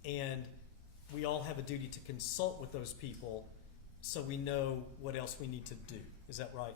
and we all have a duty to consult with those people so we know what else we need to do. Is that right?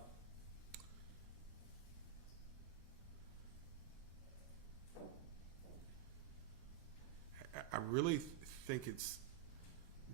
I really think it's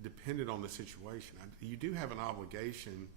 dependent on the situation. You do have an obligation.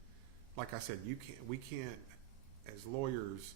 Like I said, we can't, as lawyers,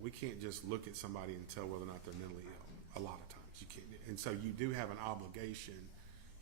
we can't just look at somebody and tell whether or not they're mentally ill. A lot of times you can't. And so you do have an obligation,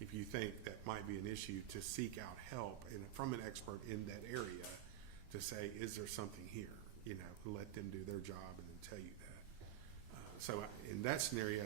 if you think that might be an issue, to seek out help from an expert in that area to say, is there something here? You know, let them do their job and then tell you that. So in that scenario,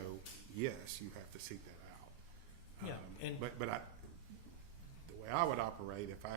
yes, you have to seek that out. Yeah, But the way I would operate, if I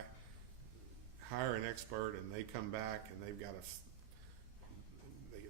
hire an expert and they come back and they've got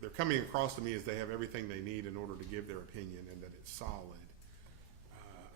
they're coming across to me as they have everything they need in order to give their opinion and that it's solid,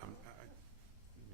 I'm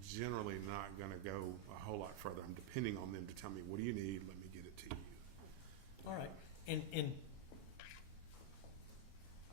generally not going to go a whole lot further. I'm depending on them to tell me, what do you need? Let me get it to you. all right.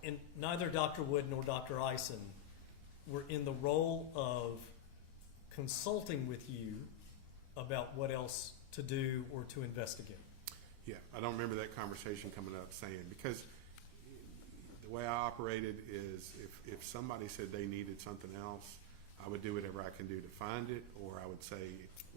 And neither Dr. Wood nor Dr. Eisen were in the role of consulting with you about what else to do or to investigate. Yeah, I don't remember that conversation coming up saying, because the way I operated is if somebody said they needed something else, I would do whatever I can do to find it, or I would say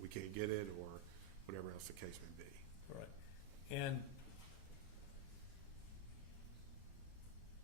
we can't get it, or whatever else the case may be. All right. And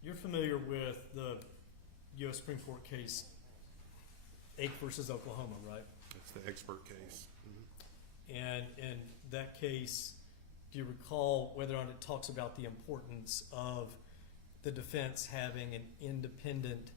you're familiar with the U.S. Supreme Court case, Ake versus Oklahoma, right? That's the expert case. Mm-hmm. And in that case, do you recall whether or not it talks about the importance of the defense having an independent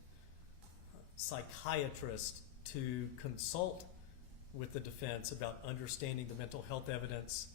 psychiatrist to consult with the defense about understanding the mental health evidence?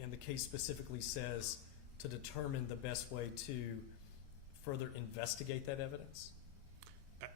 And the case specifically says to determine the best way to further investigate that evidence? I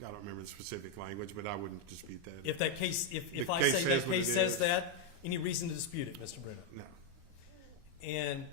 don't remember the specific language, but I wouldn't dispute that. If that case, if The I case say says that what case it says is. that, any reason to dispute it, Mr. Bruno? No. And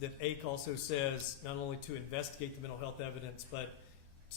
that Ake also says not only to investigate the mental health evidence, but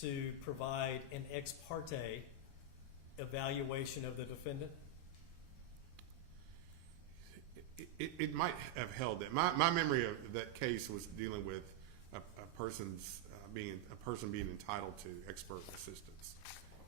to provide an ex parte evaluation of the defendant? It might have held that. My memory of that case was dealing with a person being entitled to expert assistance,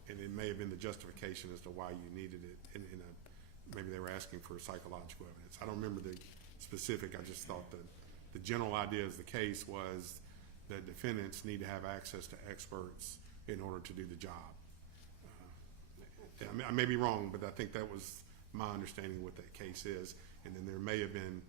and it may have been the justification as to why you needed it. Maybe they were asking for psychological evidence. I don't remember the specific. I just thought that the general idea of the case was that defendants need to have access to experts in order to do the job. I may be wrong, but I think that was my understanding of what that case is. And then there may have been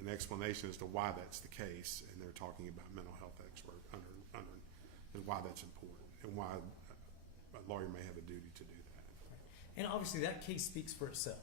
an explanation as to why that's the case, and they're talking about mental health expert and why that's important, and why a lawyer may have a duty to do that. And obviously that case speaks for itself.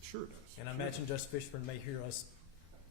Sure it does. And I Sure imagine does. Judge Fishman may hear us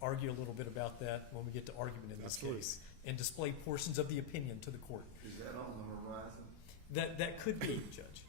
argue a little bit about that when we get to argument in this Absolutely. case, and display portions of the opinion to the court. Is that on the horizon? That could be, Judge.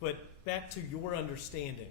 But back to your understanding,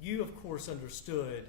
you of course understood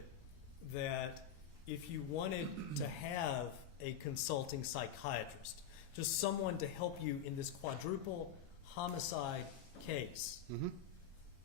that if you wanted to have a consulting psychiatrist, just someone to help you in this quadruple homicide case, Mm-hmm.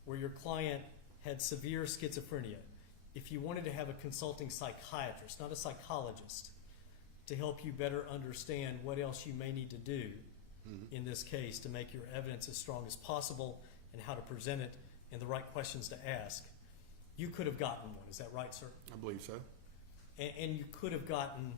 where your client had severe schizophrenia, if you wanted to have a consulting psychiatrist, not a psychologist, to help you better understand what else you may need to do Mm-hmm. in this case to make your evidence as strong as possible and how to present it and the right questions to ask, you could have gotten one. Is that right, sir? I believe so. And you could have gotten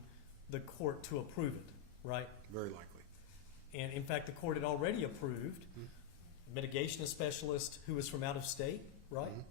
the court to approve it, right? Very likely. And in fact, the court had already approved a mitigationist specialist who was from out of state, right? Mhm.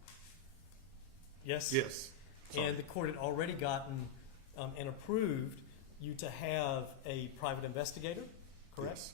Yes? Yes. Sorry. And the court had already gotten and approved you to have a private investigator, correct? Yes.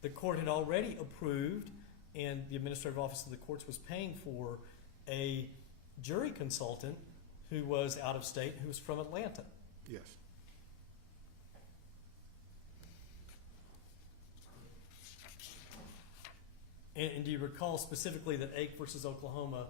The court had already approved, and the administrative office of the courts was paying for a jury consultant who was out of state, who was from Atlanta. Yes. And do you recall specifically that Ake versus Oklahoma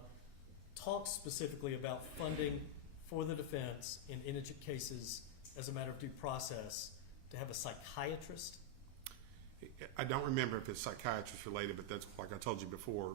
talks specifically about funding for the defense in indigent cases as a matter of due process to have a psychiatrist? I don't remember if it's psychiatrist related, but that's, like I told you before,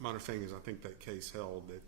my understanding is I think that case held that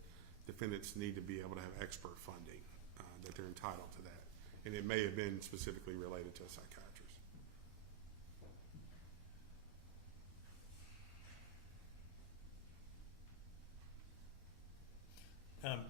defendants need to be able to have expert funding, that they're entitled to that. and it may have been specifically related to a psychiatrist.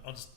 I'll just,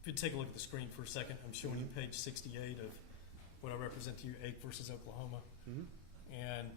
if you take a look at the screen for a second, I'm showing you page 68 of what I represent to you, Ake versus Oklahoma. Mm-hmm. And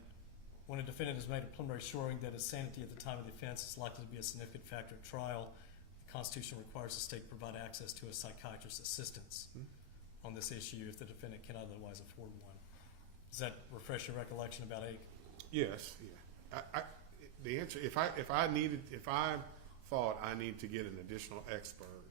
when a defendant has made a preliminary showing that his sanity at the time of the offense is likely to be a significant factor at trial, the Constitution requires the state provide access to a psychiatrist's assistance on this issue if the defendant cannot otherwise afford one. Does that refresh your recollection about Ake? Yes, yeah. The answer, if I thought I need to get an additional expert,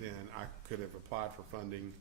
then I could have applied for funding,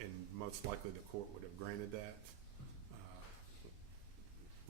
and most likely the court would have granted that,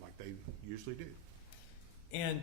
like they usually do. And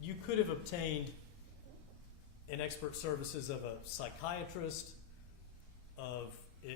you could have obtained an expert services of a psychiatrist,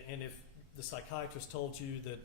and if the psychiatrist told you that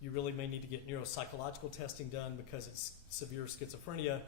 you really may need to get neuropsychological testing done because it's severe schizophrenia,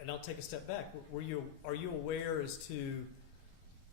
and I'll take a step back. Are you aware as to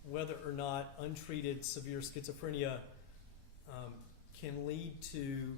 whether or not untreated severe schizophrenia can lead to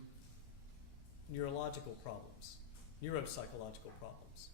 neurological problems, neuropsychological problems?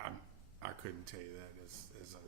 I couldn't tell you that as a.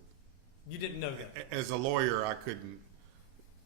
You didn't know that. As a lawyer, I couldn't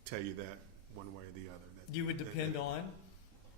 tell you that one way or the other. You would depend on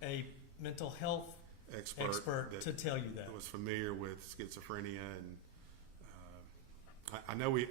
a mental health expert to tell you that. Was familiar with schizophrenia, and I know we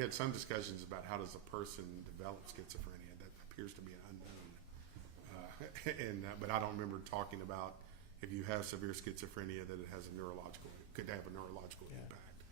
had some discussions about how does a person develop schizophrenia. That appears to be an unknown, but I don't remember talking about if you have severe schizophrenia that it has could have a neurological impact.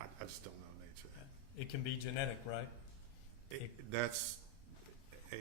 I just don't know the nature of that. It can be genetic, right? That's a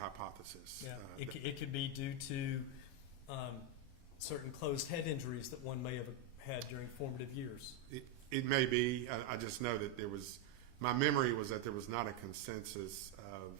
hypothesis. Yeah. It could be due to certain closed head injuries that one may have had during formative years. It may be. I just know that my memory was that there was not a consensus of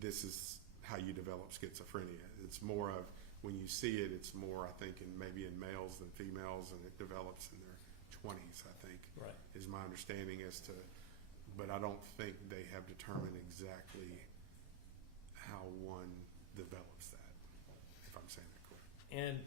this is how you develop schizophrenia. It's more of when you see it, it's more, I think, maybe in males than females, and it develops in their 20s, I think, right, is my understanding but I don't think they have determined exactly how one develops that, if I'm saying that correctly. And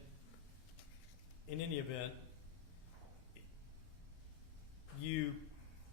in any event, you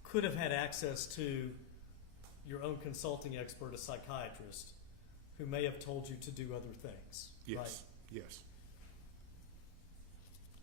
could have had access to your own consulting expert, a psychiatrist, who may have told you to do other things. Yes, right? Yes.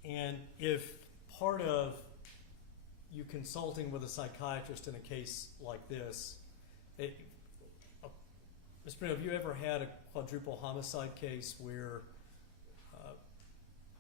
And if part of you consulting with a psychiatrist in a case like this, Ms. Bruno, have you ever had a quadruple homicide case where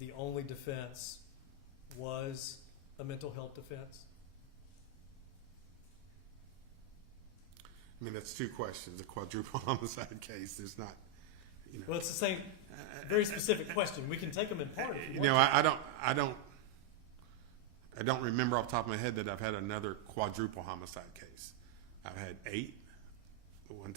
the only defense was a mental health defense? I mean, that's two questions. A quadruple homicide case, there's not, Well, it's the same, very specific question. We can take them in part if you want to. I don't remember off the top of my head that I've had another quadruple homicide case. I've had 8,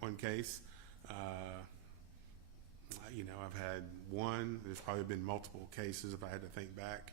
one case. I've had 1. There's probably been multiple cases, if I had to think back,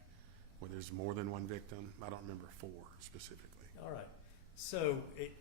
where there's more than one victim. I don't remember 4 specifically. All right. So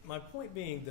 my point being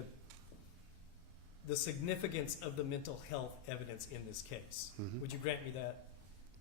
the significance of the mental health evidence in this case. Mm-hmm. Would you grant me that?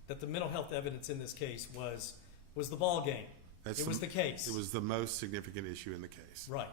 That the mental health evidence in this case was the ball game. It was the case. It was the most significant issue in the case. Right.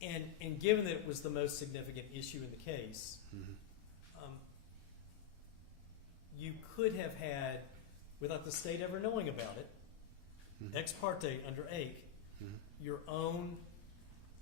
And given that it was the most significant issue in the case, Mm-hmm. You could have had, without the state ever knowing about it, Mm-hmm. ex parte under Ake, Mm-hmm. your own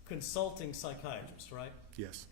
consulting psychiatrist, right? Yes.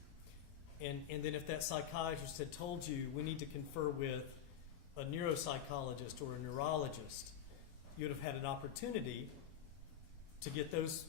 And then if that psychiatrist had told you we need to confer with a neuropsychologist or a neurologist, you'd have had an opportunity to get those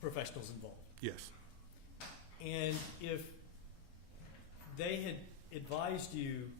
professionals involved. Yes. And if they had advised you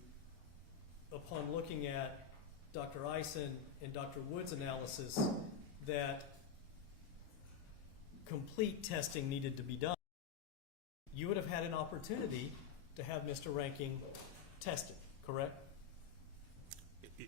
upon looking at Dr. Eisen and Dr. Wood's analysis that complete testing needed to be done, you would have had an opportunity to have Mr. Reinking tested, correct?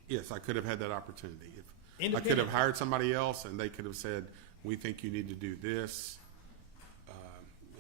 Yes, I could have had that opportunity. If I Independent. could have hired somebody else, and they could have said, "We think you need to do this,"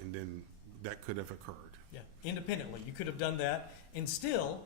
and then that could have occurred. Yeah, independently. You could have done that, and still,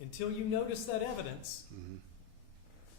until you notice that evidence, Mhm.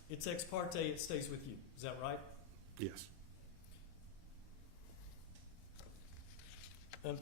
it's ex parte, it stays with you. Is that right? Yes.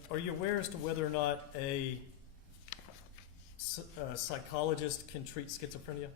Are you aware as to whether or not a psychologist can treat schizophrenia?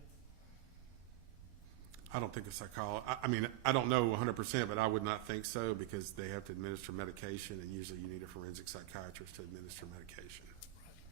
I don't think a psychologist, I mean, I don't know 100%, but I would not think so because they have to administer medication, and usually you need a forensic psychiatrist to administer medication,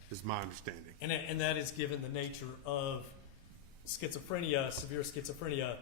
is my understanding. And that is given the nature of schizophrenia, severe schizophrenia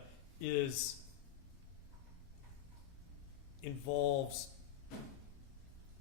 involves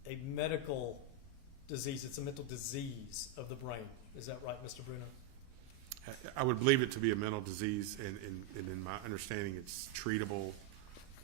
a medical disease. It's a mental disease of the brain. Is that right, Mr. Bruno? I would believe it to be a mental disease, and in my understanding, it's treatable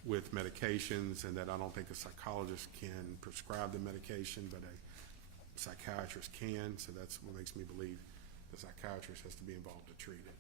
with medications, and that I don't think a psychologist can prescribe the medication, but a psychiatrist can, so that's what makes me believe the psychiatrist has to be involved to treat it.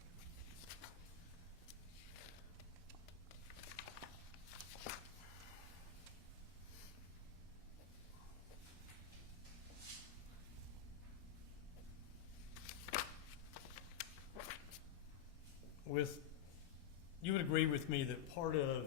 You would agree with me that part of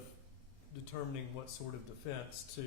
determining what sort of defense to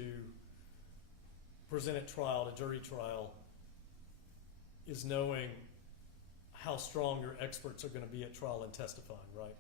present at trial, at jury trial, is knowing how strong your experts are going to be at trial and testifying, right?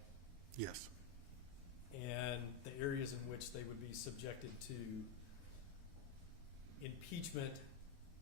Yes. And the areas in which they would be subjected to impeachment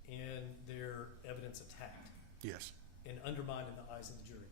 and their evidence attacked Yes. and undermined in the eyes of the jury,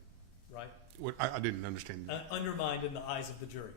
right? What, I didn't understand. Undermined in the eyes of the jury.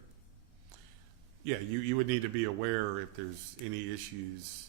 Yeah, you would need to be aware if there's any issues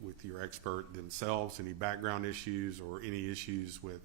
with your expert themselves, any background issues or any issues with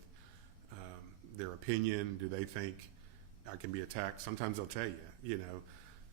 their opinion. Do they think I can be attacked? Sometimes they'll tell you,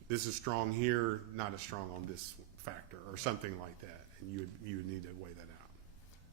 this is strong here, not as strong on this factor or something like that. And you would need to weigh that out.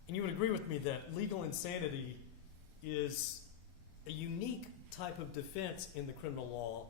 And you would agree with me that legal insanity is a unique type of defense in the criminal law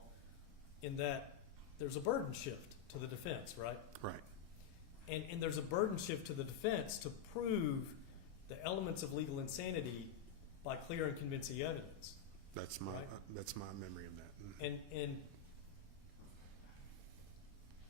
in that there's a burden shift to the defense, right? Right. And there's a burden shift to the defense to prove the elements of legal insanity by clear and convincing evidence. That's my Right. That's my memory of that. And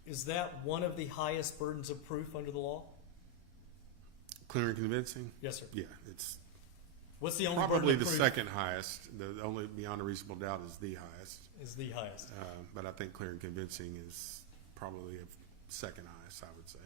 is that one of the highest burdens of proof under the law? Clear and convincing? Yes, sir. Yeah, it's What's the only probably burden the of proof? second highest. The only beyond a reasonable doubt is the highest. Is the highest. But I think clear and convincing is probably a second highest, I would say.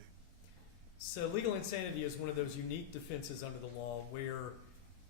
So legal insanity is one of those unique defenses under the law where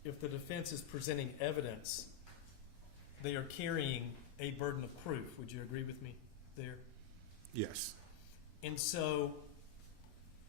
if the defense is presenting evidence, they are carrying a burden of proof. Would you agree with me there? Yes. And so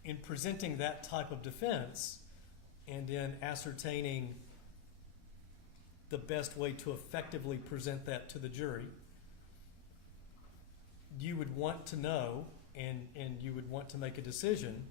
in presenting that type of defense and in ascertaining the best way to effectively present that to the jury, you would want to know and you would want to make a decision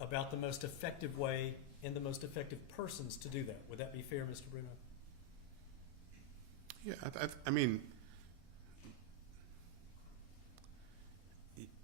about the most effective way and the most effective persons to do that. Would that be fair, Mr. Bruno? Yeah, I mean,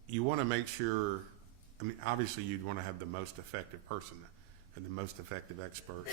you want to make sure, I mean, obviously you'd want to have the most effective person and the most effective expert,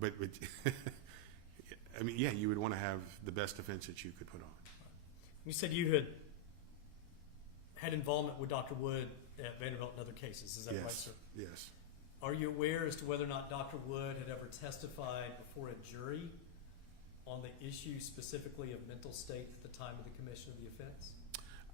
but I mean, yeah, you would want to have the best defense that you could put on. You said you had involvement with Dr. Wood at Vanderbilt and other cases. Is that right, sir? Yes. Are you aware as to whether or not Dr. Wood had ever testified before a jury on the issue specifically of mental state at the time of the commission of the offense?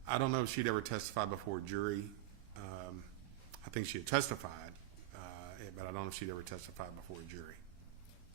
I don't know if she'd ever testified before a jury. I think she had testified, but I don't know if she'd ever testified before a jury.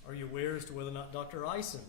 Are you aware as to whether or not Dr. Eisen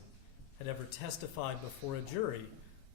had ever testified before a jury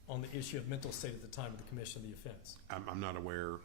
on the issue of mental state at the time of the commission of the offense? I'm not aware.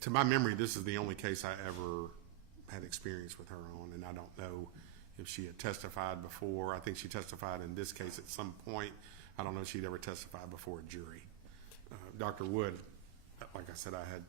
To my memory, this is the only case I ever had experience with her on, and I don't know if she had testified before. I think she testified in this case at some point. I don't know if she'd ever testified before a jury. Dr. Wood, like I said, I had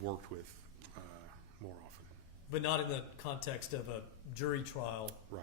worked with more often. But not in the context of a jury trial. Right.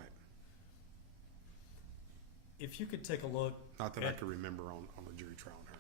If you could take a look. Not that I could remember on a jury trial on her.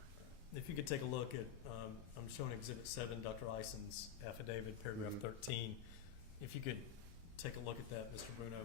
if you could take a look at, I'm showing Exhibit 7, Dr. Ison's affidavit, paragraph 13. If you could take a look at that, Mr. Bruno.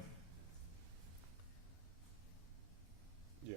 Yeah.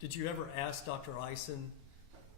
Did you ever ask Dr. Ison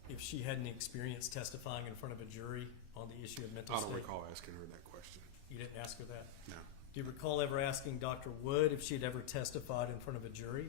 if she had any experience testifying in front of a jury on the issue of mental I state? don't recall asking her that question. You didn't ask her that? No. Do you recall ever asking Dr. Wood if she had ever testified in front of a jury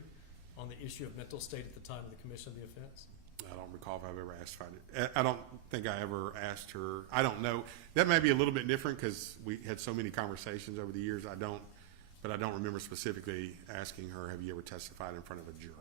on the issue of mental state at the time of the commission of the offense? I don't recall if I've ever asked her. I don't think I ever asked her. I don't know. That may be a little bit different because we had so many conversations over the years. But I don't remember specifically asking her, have you ever testified in front of a jury?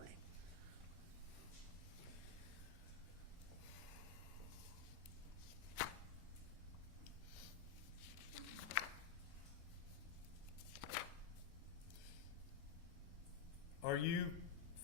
Are you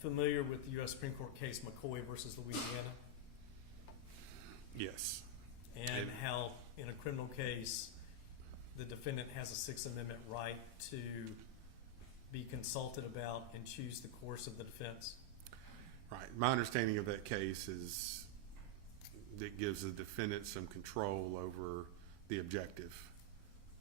familiar with the U.S. Supreme Court case McCoy versus Louisiana? Yes. And how in a criminal case, the defendant has a Sixth Amendment right to be consulted about and choose the course of the defense? Right. My understanding of that case is that gives the defendant some control over the objective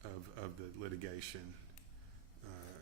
of the litigation,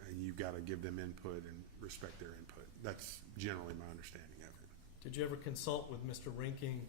and you've got to give them input and respect their input. That's generally my understanding of it. Did you ever consult with Mr. Reinking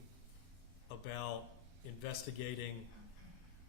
about investigating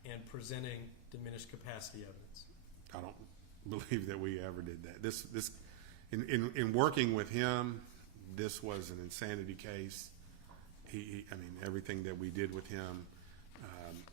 and presenting diminished capacity evidence? I don't believe that we ever did that. In working with him, this was an insanity case. I mean, everything that we did with him,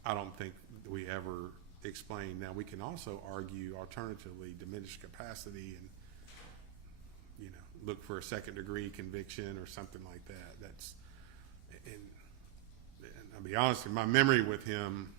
I don't think we ever explained. Now, we can also argue alternatively diminished capacity and, look for a second-degree conviction or something like that. And I'll be honest, in my memory with him,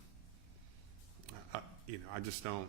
I just don't.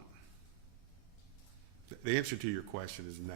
The answer to your question is no.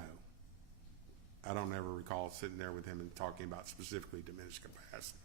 I don't ever recall sitting there with him and talking about specifically diminished capacity.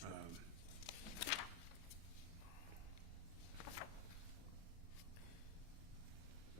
Sure.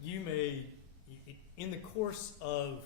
You may, in the course of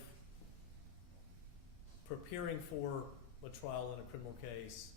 preparing for a trial in a criminal case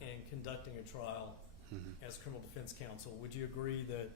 and conducting a trial as criminal defense counsel, would you agree that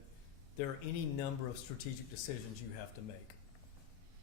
there are any number of strategic decisions you have to make?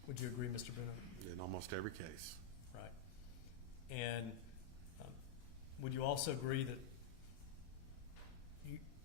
Would you agree, Mr. Bruno? In almost every case. Right. And would you also agree that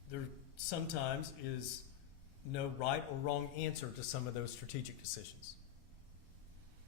there sometimes is no right or wrong answer to some of those strategic decisions?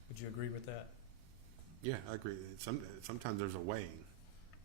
Would you agree with that? Yeah, I agree. Sometimes there's a weighing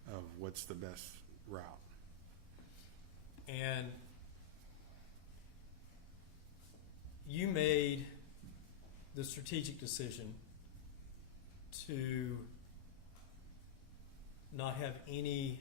of what's the best route. And you made the strategic decision to not have any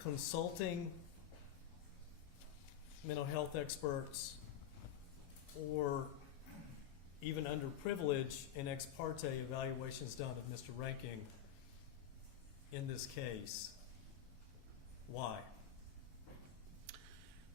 consulting mental health experts or even underprivileged and ex parte evaluations done of Mr. Reinking in this case. Why?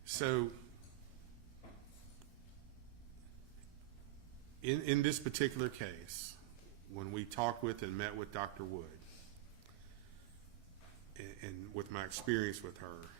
So, in this particular case, when we talked with and met with Dr. Wood, and with my experience with her,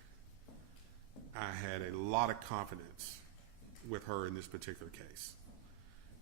I had a lot of confidence with her in this particular case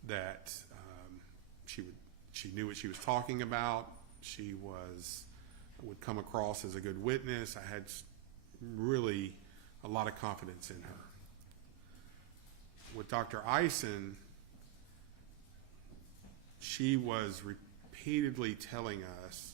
that she knew what she was talking about. She would come across as a good witness. I had really a lot of confidence in her. With Dr. Ison, she was repeatedly telling us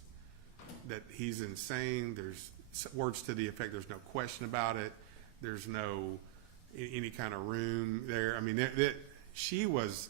that he's insane. There's words to the effect, there's no question about it. There's no any kind of room there. I mean, she was,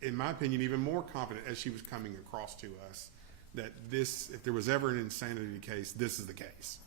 in my opinion, even more confident as she was coming across to us that if there was ever an insanity case, this is the case.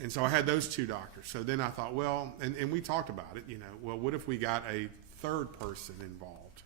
And so I had those two doctors. So then I thought, well, and we talked about it, well, what if we got a third person involved?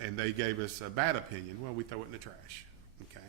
And they gave us a bad opinion. Well, we throw it in the trash. Okay.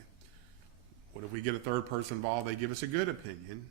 What if we get a third person involved? They give us a good opinion.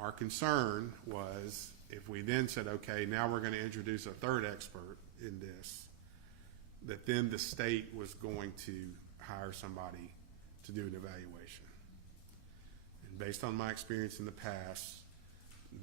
Our concern was if we then said, okay, now we're going to introduce a third expert in this, that then the state was going to hire somebody to do an evaluation. based on my experience in the past,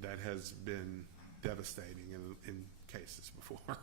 that has been devastating in cases before.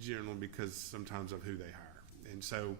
Generally because sometimes of who they hire. And so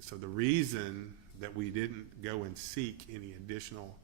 so the reason that we didn't go and seek any additional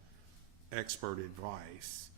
expert advice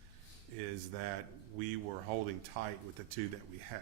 is that we were holding tight with the two that we had.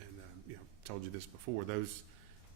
And told you this before,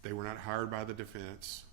they were not hired by the defense,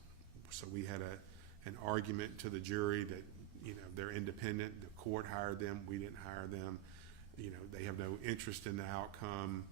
so we had an argument to the jury that they're independent. The court hired them, we didn't hire them. They have no interest in the outcome.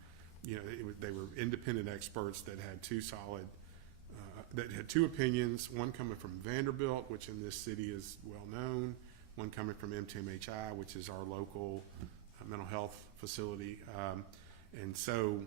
They were independent experts that had two opinions, one coming from Vanderbilt, which in this city is well known, one coming from MTMHI, which is our local mental health facility. And so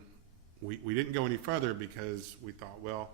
we didn't go any further because we thought, well,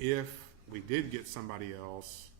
if we did get somebody else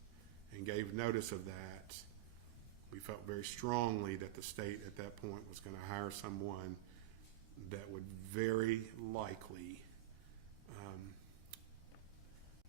and gave notice of that, we felt very strongly that the state at that point was going to hire someone that would very likely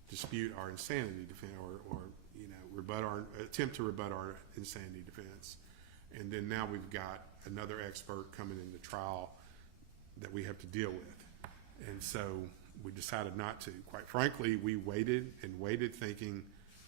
dispute our insanity defense or attempt to rebut our insanity defense. And then now we've got another expert coming into trial that we have to deal with. And so we decided not to. Quite frankly, we waited and waited thinking,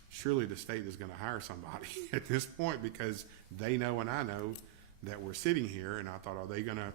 surely the state is going to hire somebody at this point because they know and I know that we're sitting here. And I thought, are they going to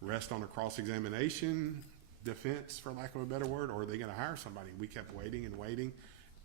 rest on a cross-examination defense, for lack of a better word, or are they going to hire somebody? We kept waiting and waiting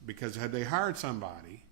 because had they hired somebody,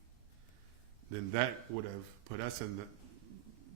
then that would have put us in the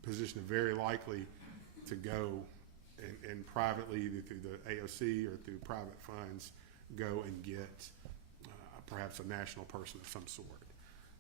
position of very likely to go and privately, either through the AOC or through private funds, go and get perhaps a national person of some sort.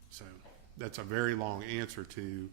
So that's a very long answer to,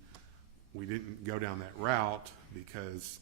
we didn't go down that route because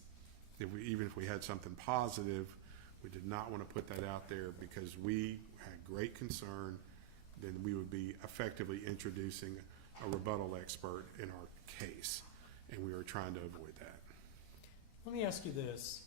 even if we had something positive, we did not want to put that out there because we had great concern that we would be effectively introducing a rebuttal expert in our case, and we were trying to avoid that. Let me ask you this.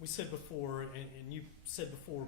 We said before, and you said before,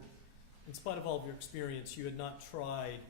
in spite of all of your experience, you had not tried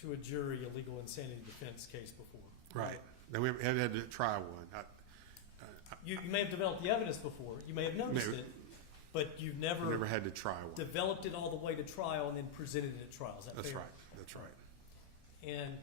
to a jury a legal insanity defense case before. Right. Then we had to try one. You may have developed the evidence before. You may have noticed it, but you've never had to try one. Developed it all the way to trial and then presented it at trial. Is that That's fair? right. That's right. And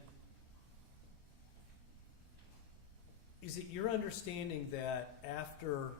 is it your understanding that after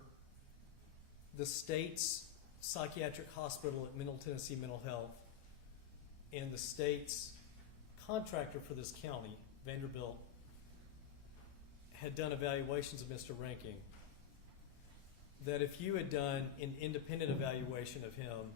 the state's psychiatric hospital at Middle Tennessee Mental Health and the state's contractor for this county, Vanderbilt, had done evaluations of Mr. Reinking, that if you had done an independent evaluation of him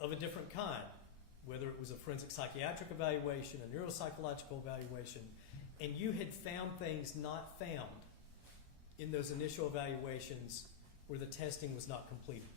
of a different kind, whether it was a forensic psychiatric evaluation, a neuropsychological evaluation, and you had found things not found in those initial evaluations where the testing was not completed,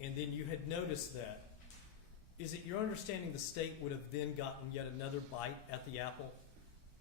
and then you had noticed that, is it your understanding the state would have then gotten yet another bite at the apple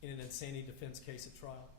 in an insanity defense case at trial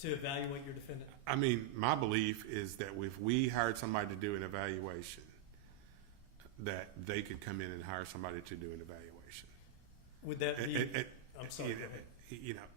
to evaluate your defendant? I mean, my belief is that if we hired somebody to do an evaluation, that they could come in and hire somebody to do an evaluation. Would that be? I'm sorry. Go ahead.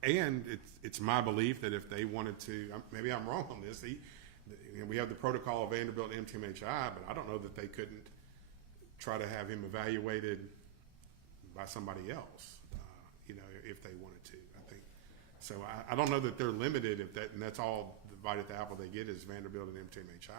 And it's my belief that if they wanted to, maybe I'm wrong on this. We have the protocol of Vanderbilt and MTMHI, but I don't know that they couldn't try to have him evaluated by somebody else. If they wanted to, I think. So I don't know that they're limited and that's all the bite at the apple they get is Vanderbilt and MTMHI.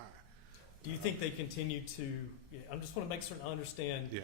Do you think they continue to? I just want to make certain I understand Yeah.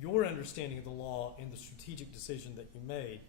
your understanding of the law and the strategic decision that you made.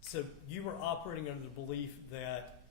So you were operating under the belief that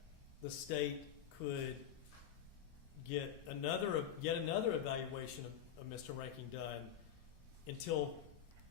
the state could get yet another evaluation of Mr. Reinking done until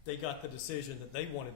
they got the decision that they wanted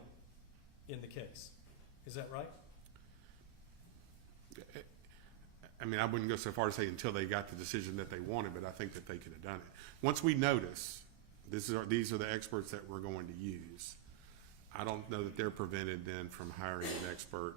in the case. Is that right? I mean, I wouldn't go so far to say until they got the decision that they wanted, but I think that they could have done it. Once we notice these are the experts that we're going to use, I don't know that they're prevented then from hiring an expert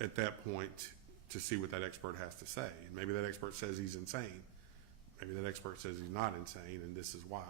at that point to see what that expert has to say. And maybe that expert says he's insane. Maybe that expert says he's not insane, and this is why.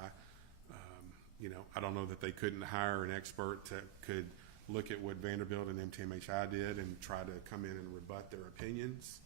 I don't know that they couldn't hire an expert that could look at what Vanderbilt and MTMHI did and try to come in and rebut their opinions.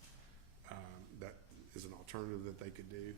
That is an alternative that they could do.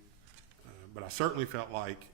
But I certainly felt like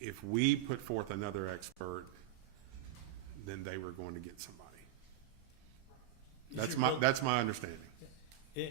if we put forth another expert, then they were going to get somebody. That's my understanding.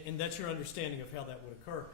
And that's your understanding of how that would occur.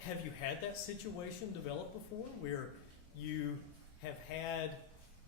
Have you had that situation develop before where you have had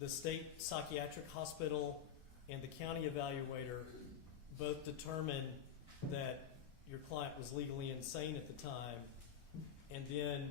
the state psychiatric hospital and the county evaluator both determine that your client was legally insane at the time, and then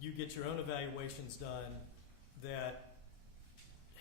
you get your own evaluations done that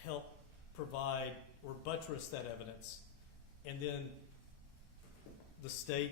help provide or buttress that evidence, and then the state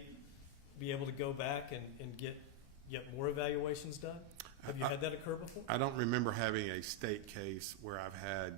be able to go back and get yet more evaluations done? Have you had that occur before? I don't remember having a state case where I've had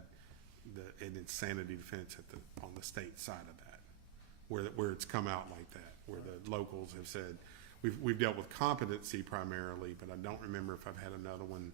an insanity defense on the state side of that, where it's come out like that, where the locals have said, we've dealt with competency primarily, but I don't remember if I've had another one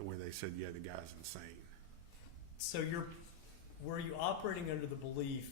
where they said, yeah, the guy's insane. So were you operating under the belief,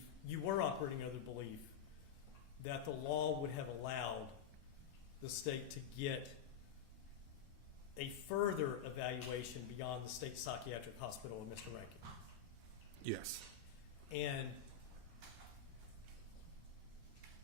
that the law would have allowed the state to get a further evaluation beyond the state psychiatric hospital of Mr. Rankin? Yes. And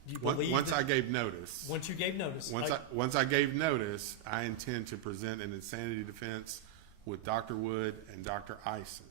do you believe Once I gave notice. Once you gave notice. Once I gave notice, I intend to present an insanity defense with Dr. Wood and Dr. Eisen.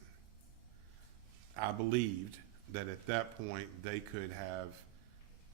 I believed that at that point they could have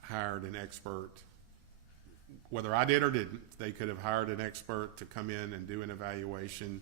hired an expert. Whether I did or didn't, they could have hired an expert to come in and do an evaluation.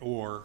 Or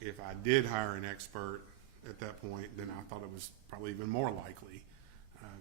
if I did hire an expert at that point, then I thought it was probably even more likely,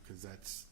because that's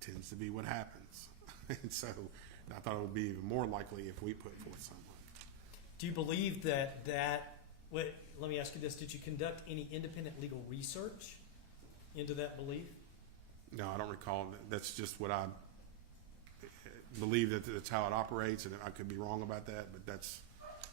tends to be what happens. And so I thought it would be even more likely if we put forth someone. Do you believe that let me ask you this, did you conduct any independent legal research into that belief? No, I don't recall. That's just what I believe, that's how it operates, and I could be wrong about that, but that's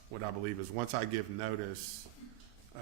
what I believe is once I give notice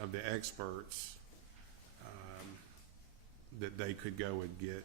of the experts, that they could go and get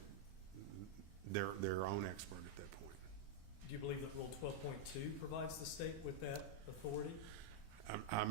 their own expert at that point. Do you believe that Rule 12.2 provides the state with that authority? I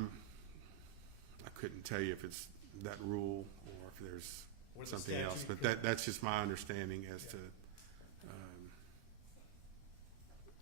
couldn't tell you if it's that rule or if there's something else, but that's just my understanding as to.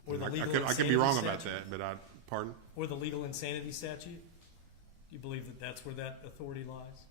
I could be wrong about that, but pardon? Or the legal insanity statute? Do you believe that that's where that authority lies?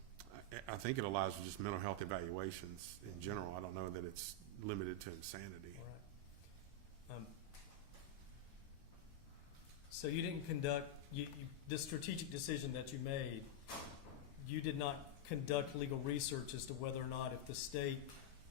I think it allows just mental health evaluations in general. I don't know that it's limited to insanity. All right. So you didn't conduct the strategic decision that you made. You did not conduct legal research as to whether or not if the state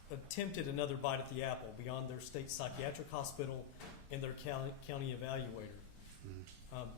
attempted another bite at the apple beyond their state psychiatric hospital and their county evaluator. Mm-hmm.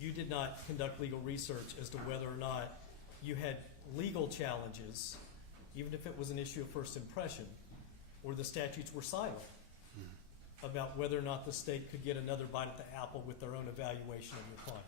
You did not conduct legal research as to whether or not you had legal challenges, even if it was an issue of first impression, or the statutes were silent about whether or not the state could get another bite at the apple with their own evaluation of your client.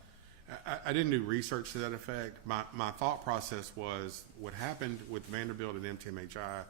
I didn't do research to that effect. My thought process was what happened with Vanderbilt and MTMHI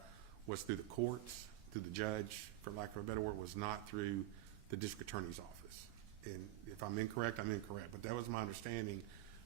was through the courts, through the judge, for lack of a better word, was not through the district attorney's office. And if I'm incorrect, I'm incorrect. But that was my understanding,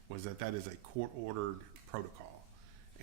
was that is a court-ordered protocol,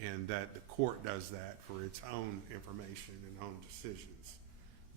and that the court does that for its own information and own decisions.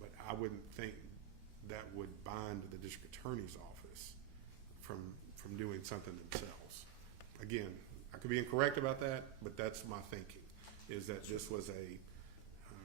But I wouldn't think that would bind the district attorney's office from doing something themselves. Again, I could be incorrect about that, but that's my thinking, is that this was a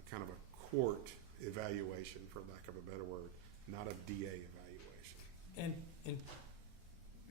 kind of a court evaluation, for lack of a better word, not a DA evaluation. And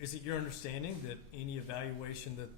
is it your understanding that any evaluation that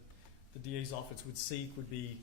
the DA's office would seek would be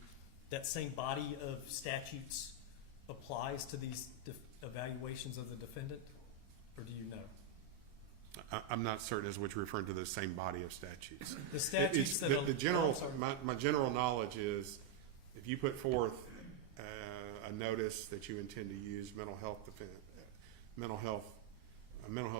that same body of statutes applies to these evaluations of the defendant, or do you know? I'm not certain as what you're referring to, the same body of statutes. The statutes that the general, my general knowledge is if you put forth a notice that you intend to use mental health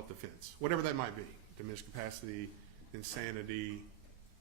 defense, whatever that might be, diminished capacity, insanity,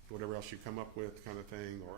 whatever else you come up with, kind of thing, or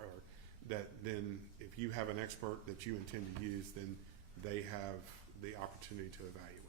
that then if you have an expert that you intend to use, then they have the opportunity to evaluate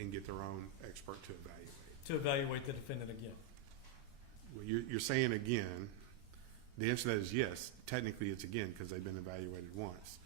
and get their own expert to evaluate. To evaluate the defendant again. Well, you're saying again. The answer to that is yes. Technically, it's again because they've been evaluated once.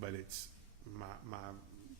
But it's my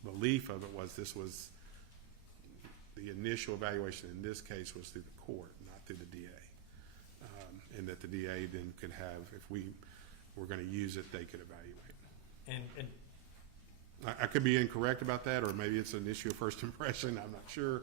belief of it was this was the initial evaluation in this case was through the court, not through the DA, and that the DA then could have, if we were going to use it, they could evaluate. And I could be incorrect about that, or maybe it's an issue of first impression. I'm not sure,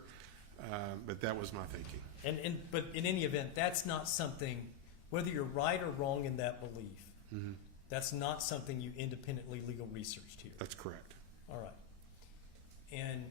but that was my thinking. but in any event, that's not something. Whether you're right or wrong in that belief, Mm-hmm. that's not something you independently legal researched here. That's correct. All right. And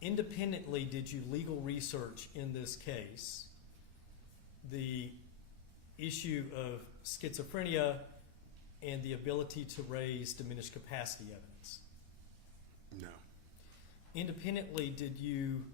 independently, did you legal research in this case the issue of schizophrenia and the ability to raise diminished capacity evidence? No. Independently, did you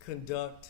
conduct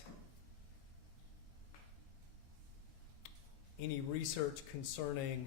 any research concerning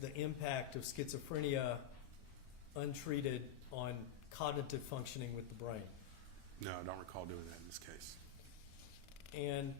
the impact of schizophrenia untreated on cognitive functioning with the brain? No, I don't recall doing that in this case. And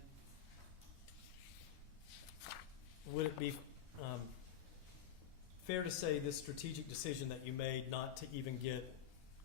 would it be fair to say this strategic decision that you made not to even get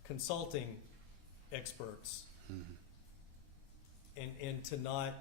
consulting experts and to not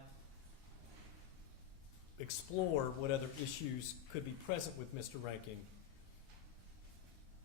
explore what other issues could be present with Mr. Reinking,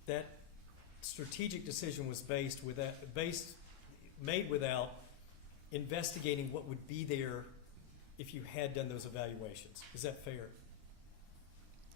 that strategic decision was made without investigating what would be there if you had done those evaluations? Is that fair?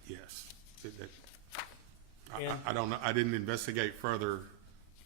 Yes. And- I don't know. I didn't investigate further,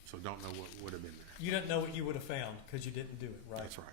so don't know what would have been there. You don't know what you would have found because you didn't do it, right? That's right.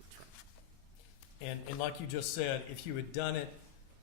That's right. And like you just said, if you had done it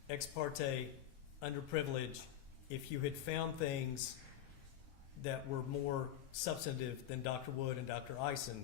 ex parte, underprivileged, if you had found things that were more substantive than Dr. Wood and Dr. Eisen,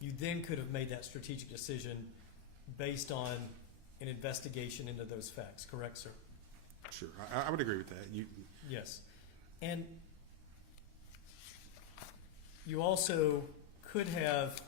you then could have made that strategic decision based on an investigation into those facts. Correct, sir? Sure. I would agree with that. Yes. And you also could have,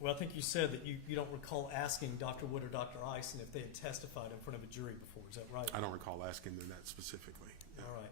well, I think you said that you don't recall asking Dr. Wood or Dr. Eisen if they had testified in front of a jury before. Is that right? I don't recall asking them that specifically. Yeah. All right.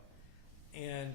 And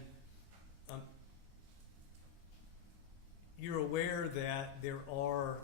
you're aware that there are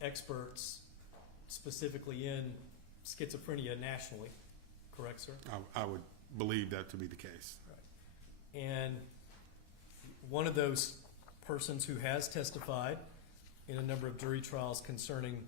experts specifically in schizophrenia nationally, correct, sir? I would believe that to be the case. Right. And one of those persons who has testified in a number of jury trials concerning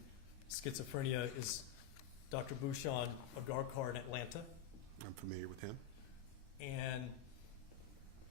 schizophrenia is Dr. Bhushan Agarkar in Atlanta. I'm familiar with him. And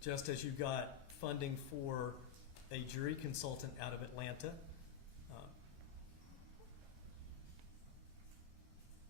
just as you got funding for a jury consultant out of Atlanta,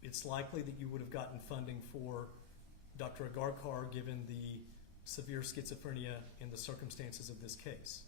it's likely that you would have gotten funding for Dr. Agarkar given the severe schizophrenia in the circumstances of this case.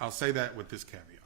I'll say that with this caveat.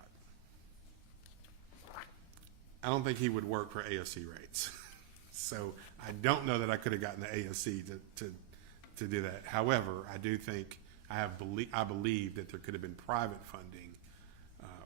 I don't think he would work for ASC rates. So I don't know that I could have gotten the ASC to do that. However, I do think I believe that there could have been private funding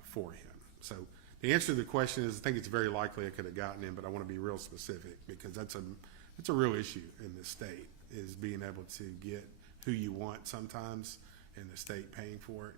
for him. So the answer to the question is I think it's very likely I could have gotten him, but I want to be real specific because that's a real issue in this state is being able to get who you want sometimes and the state paying for it.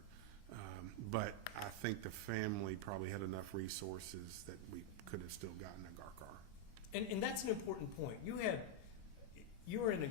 But I think the family probably had enough resources that we could have still gotten a Garkar. And that's an important point. You were in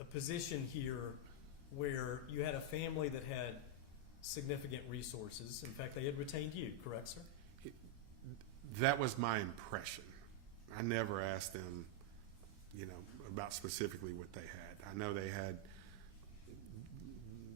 a position here where you had a family that had significant resources. In fact, they had retained you, correct, sir? That was my impression. I never asked them, about specifically what they had. I know they had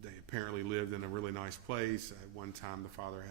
they apparently lived in a really nice place. At one time, the father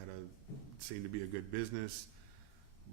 seemed to be a good business,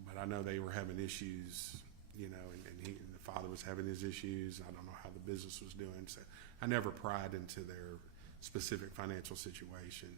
but I know they were having issues, and the father was having his issues. I don't know how the business was doing, so I never pried into their specific financial situation.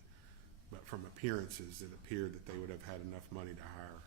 But from appearances, it appeared that they would have had enough money to hire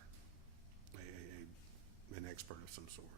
an expert of some sort.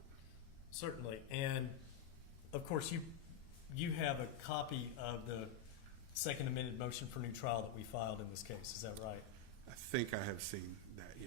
Certainly, and of course, you have a copy of the second amended motion for new trial that we filed in this case. Is that right? I think I have seen that, yeah.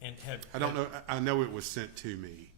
And I don't know. I know it was sent to me.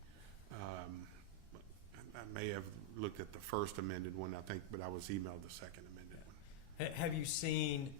I may have looked at the first amended one, I think, but I was emailed the second amended one. Have you seen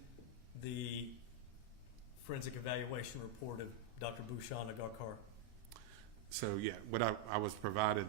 the forensic evaluation report of Dr. Bhushan Agarkar? So yeah, what I was provided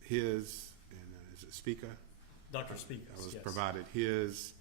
his, and is it Spica? Dr. Speakers, I was yes. provided his,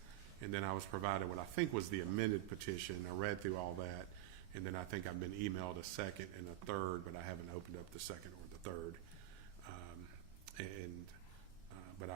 and then I was provided what I think was the amended petition. I read through all that, and then I think I've been emailed a second and a third, but I haven't opened up the second or the third. But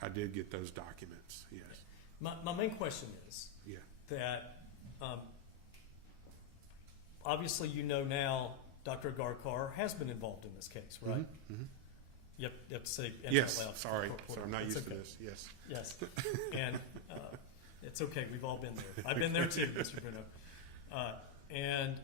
I did get those documents, yes. My main question is Yeah. that obviously now Dr. Agarkar has been involved in this case, right? Mm-hmm. You have to say Yes, out loud. sorry, I'm not It's used to okay. this, yes. Yes, and it's okay. We've all been there. I've been there too, Mr. Bruno. And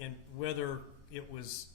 and whether it was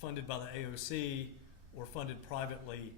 funded by the AOC or funded privately,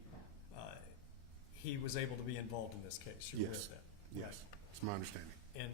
he was able to be involved in this case. You're aware Yes. of that? Yes, it's my understanding.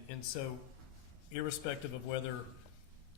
And so, irrespective of whether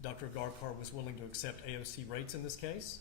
Dr. Agarkar was willing to accept AOC rates in this case,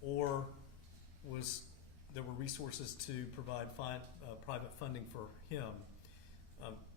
or there were resources to provide private funding for him,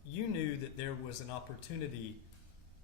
you knew that there was an opportunity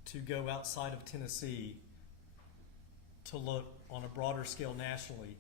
to go outside of Tennessee to look on a broader scale nationally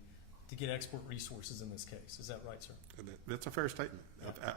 to get expert resources in this case. Is that right, sir? That's a fair statement.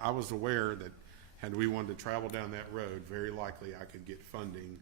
I was aware that had we wanted to travel down that road, very likely I could get funding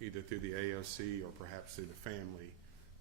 either through the AOC or perhaps through the family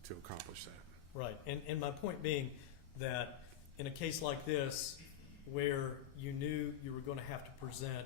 to accomplish that. Right, and my point being that in a case like this, where you knew you were going to have to present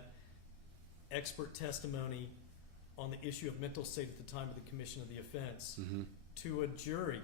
expert testimony on the issue of mental state at the time of the commission of the offense to a jury,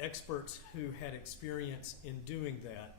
experts who had experience in doing that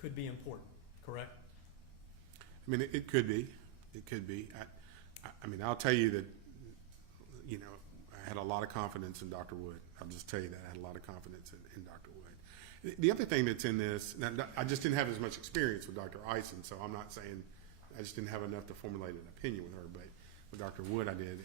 could be important, correct? I mean, it could be. It could be. I mean, I'll tell you that, I had a lot of confidence in Dr. Wood. I'll just tell you that. I had a lot of confidence in Dr. Wood. The other thing that's in this, now, I just didn't have as much experience with Dr. Eisen, so I'm not saying I just didn't have enough to formulate an opinion with her, but with Dr. Wood I did.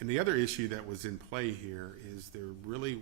And the other issue that was in play here is there really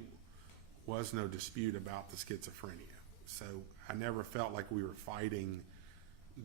was no dispute about the schizophrenia. So I never felt like we were fighting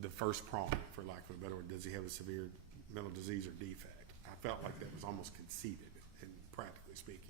the first prong, for lack of a better word. Does he have a severe mental disease or defect? I felt like that was almost conceded, and practically speaking.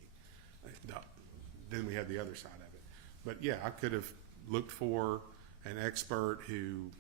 Then we had the other side of it. But yeah, I could have looked for an expert who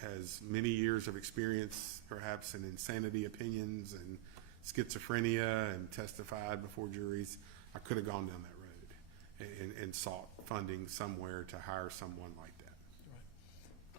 has many years of experience, perhaps in insanity opinions and schizophrenia, and testified before juries. I could have gone down that road and sought funding somewhere to hire someone like that.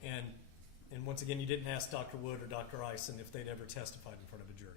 Right. And once again, you didn't ask Dr. Wood or Dr. Eisen if they'd ever testified in front of a jury.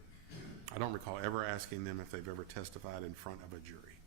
I don't recall ever asking them if they've ever testified in front of a jury.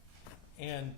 And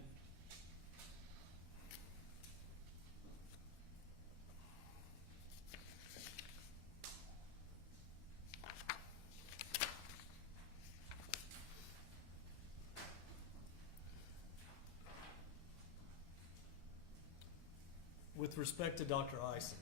with respect to Dr. Eisen,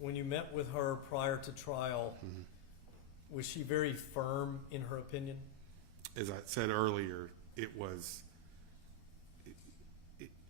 when you met with her prior to trial, was she very firm in her opinion? As I said earlier,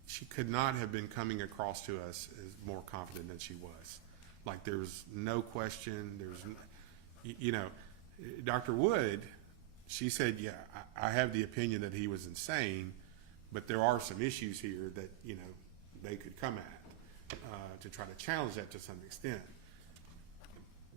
she could not have been coming across to us as more confident than she was. Like, there's no question, Dr. Wood, she said, yeah, I have the opinion that he was insane, but there are some issues here that, they could come at to try to challenge that to some extent.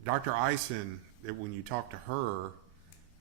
Dr. Eisen, when you talk to her,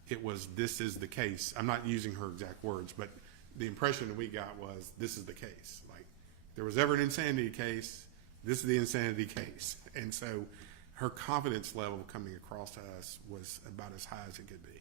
it was, this is the case. I'm not using her exact words, but the impression that we got was, this is the case. Like, if there was ever an insanity case, this is the insanity case. And so her confidence level coming across to us was about as high as it could be.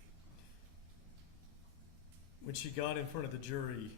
When she got in front of the jury,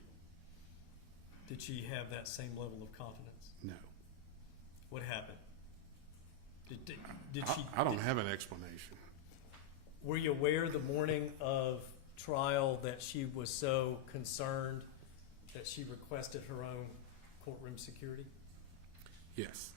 did she have that same level of confidence? No. What happened? Did she? I don't have an explanation. Were you aware the morning of trial that she was so concerned that she requested her own courtroom security? Yes.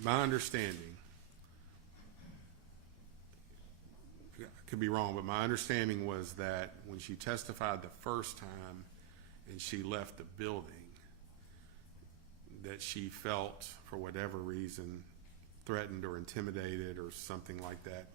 My understanding, I could be wrong, but my understanding was that when she testified the first time and she left the building, that she felt, for whatever reason, threatened or intimidated or something like that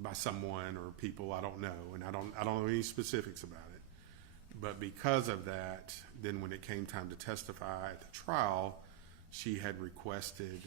by someone or people, I don't know, and I don't know any specifics about it. But because of that, then when it came time to testify at the trial, she had requested,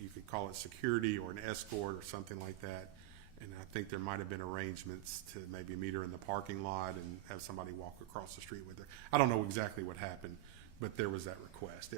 you could call it security or an escort or something like that. And I think there might have been arrangements to maybe meet her in the parking lot and have somebody walk across the street with her. I don't know exactly what happened, but there was that request.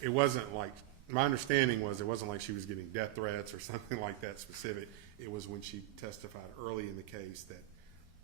It wasn't like, my understanding was it wasn't like she was getting death threats or something like that specific. It was when she testified early in the case that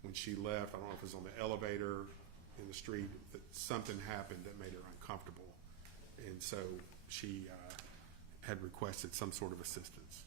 when she left, I don't know if it was on the elevator in the street, that something happened that made her uncomfortable. And so she had requested some sort of assistance.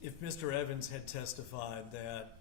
If Mr. Evans had testified that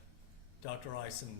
Dr. Eisen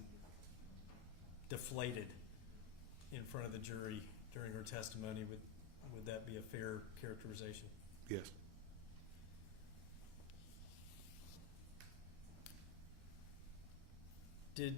deflated in front of the jury during her testimony, would that be a fair characterization? Yes. You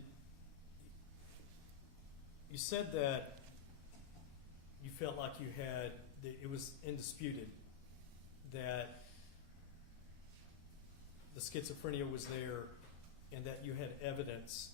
said that you felt like that it was indisputed that the schizophrenia was there and that you had evidence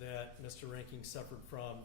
that Mr. Reinking suffered from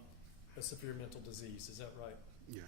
a severe mental disease. Is that right? Yes.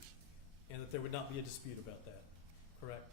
And that there would not be a dispute about that, correct?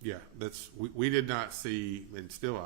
Yeah, we did not see, and still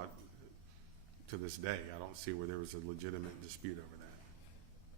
to this day, I don't see where there was a legitimate dispute over that.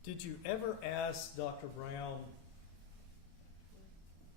Did you ever ask Dr. Brown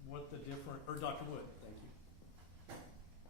what the different, or Dr. Wood, thank you.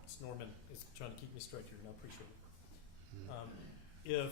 It's Norman is trying to keep me straight here, and I appreciate it. If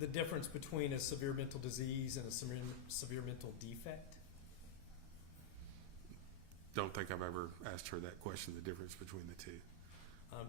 the difference between a severe mental disease and a severe mental defect? Don't think I've ever asked her that question, the difference between the two.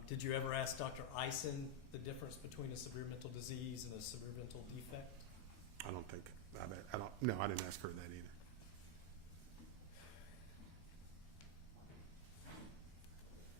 Did you ever ask Dr. Eisen the difference between a severe mental disease and a severe mental defect? I don't think, no, I didn't ask her that either.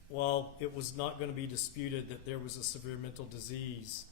Well, it was not going to be disputed that there was a severe mental disease.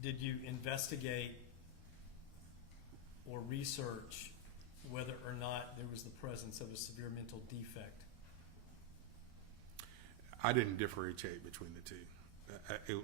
Did you investigate or research whether or not there was the presence of a severe mental defect? I didn't differentiate between the two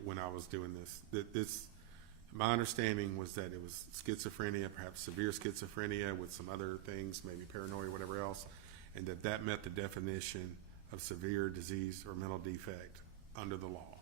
when I was doing this. My understanding was that it was schizophrenia, perhaps severe schizophrenia with some other things, maybe paranoia or whatever else, and that met the definition of severe disease or mental defect under the law.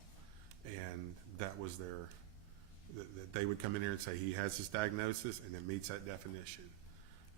And that was that they would come in here and say he has this diagnosis and it meets that definition.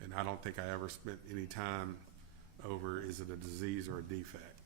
And I don't think I ever spent any time over, is it a disease or a defect?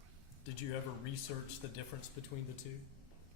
Did you ever research the difference between the two?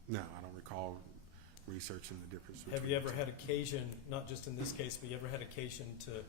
No, I don't recall researching the difference between Have you the ever two. had occasion, not just in this case, but you ever had occasion to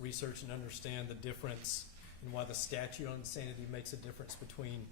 research and understand the difference and why the statute on insanity makes a difference between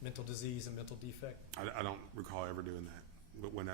mental disease and mental defect? I don't recall ever doing that. But when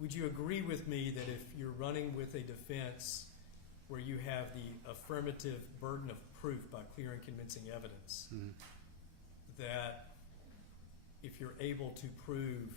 Would you agree with me that if you're running with a defense where you have the affirmative burden of proof by clear and convincing evidence, that if you're able to prove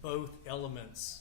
both elements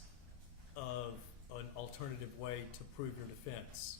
of an alternative way to prove your defense,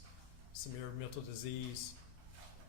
severe mental disease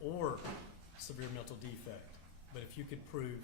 or severe mental defect, but if you could prove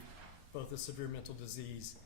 both a severe mental disease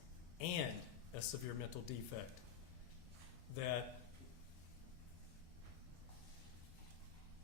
and a severe mental defect, that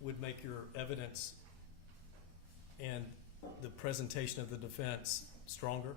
would make your evidence and the presentation of the defense stronger?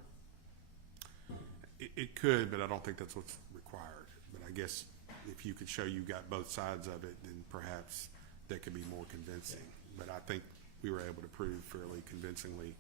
It could, but I don't think that's what's required. But I guess if you could show you got both sides of it, then perhaps that could be more convincing. But I think we were able to prove fairly convincingly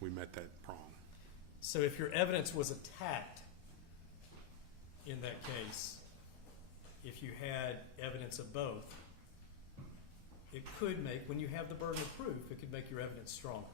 we met that prong. So if your evidence was attacked in that case, if you had evidence of both, it could make, when you have the burden of proof, it could make your evidence stronger.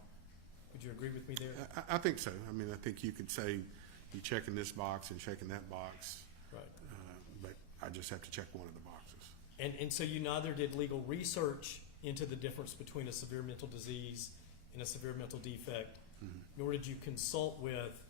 Would you agree with me there? I think so. I mean, I think you could say you checking this box and checking that box, Right. but I just have to check one of the boxes. And so you neither did legal research into the difference between a severe mental disease and a severe mental defect, nor did you consult with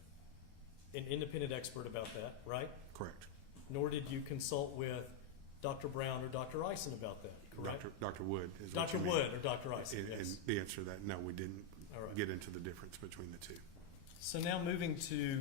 an independent expert about that, right? Correct. Nor did you consult with Dr. Brown or Dr. Ison about that, correct? Dr. Wood is what Dr. you mean. Wood or Dr. Ison, And yes. the answer to that, no, we didn't All right. get into the difference between the two. So now moving to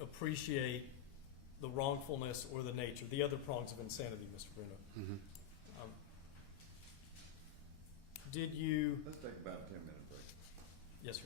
appreciate the wrongfulness or the nature, the other prongs of insanity, Mr. Bruno. Did you, Let's take about a 10-minute break. yes, sir.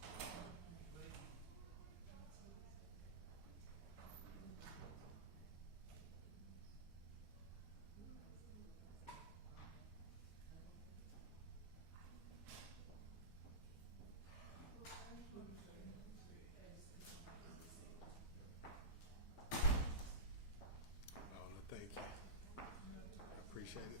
appreciate it.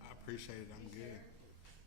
I appreciate it. I'm good.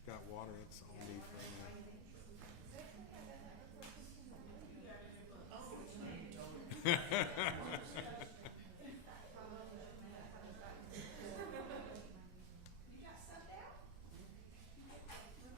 Got water. That's all I need for now.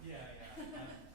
Yeah,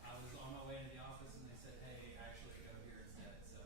I was on my way into the office and they said, hey, actually go here instead, so.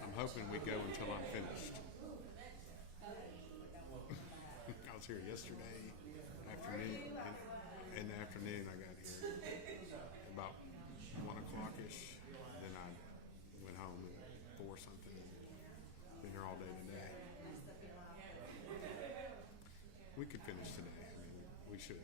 I'm hoping we go until I'm finished. I was here yesterday afternoon. In the afternoon, I got here about 1 o'clock-ish. Then I went home at 4 something. Been here all day today. We could finish today. I mean, we should.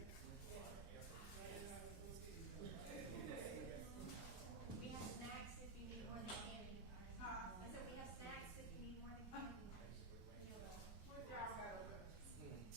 We have snacks if you need more than candy. I said we have snacks if you need more than candy.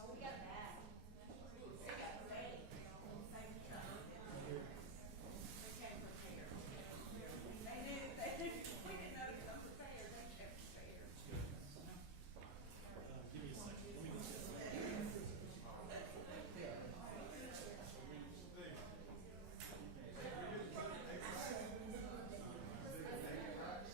Oh, we got that. We got ready.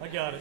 I got it.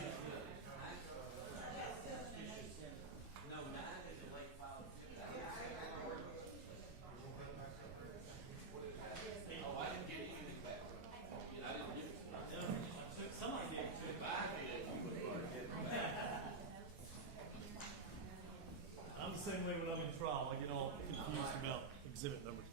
I'm the same way when I'm in trial. I get all confused about exhibit numbers.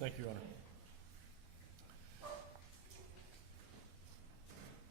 Thank you, Your Honor.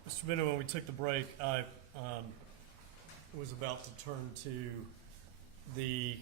Mr. Bennett, when we took the break, I was about to turn to the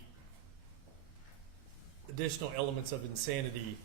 additional elements of insanity,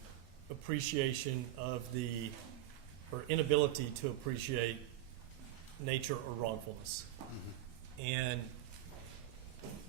appreciation of the, or inability to appreciate nature or wrongfulness. And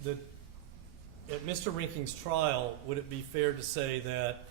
at Mr. Reinking's trial, would it be fair to say that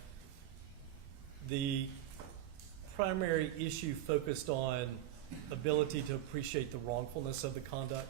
the primary issue focused on ability to appreciate the wrongfulness of the conduct?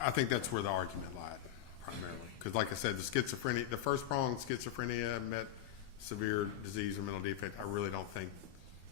I think that's where the argument lied primarily. Because like I said, the schizophrenia, the first prong, schizophrenia, met severe disease or mental defect, I really don't think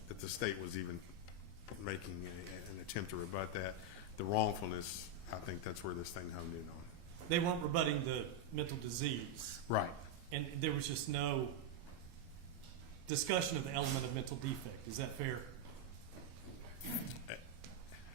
that the state was even making an attempt to rebut that. The wrongfulness, I think that's where this thing honed in on. They weren't rebutting the mental disease, Right. and there was just no discussion of the element of mental defect. Is that fair? I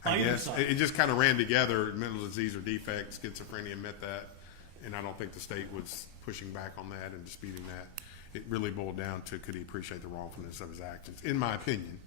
By either guess side. it just kind of ran together. Mental disease or defect, schizophrenia met that, and I don't think the state was pushing back on that and disputing that. It really boiled down to could he appreciate the wrongfulness of his actions. In my opinion,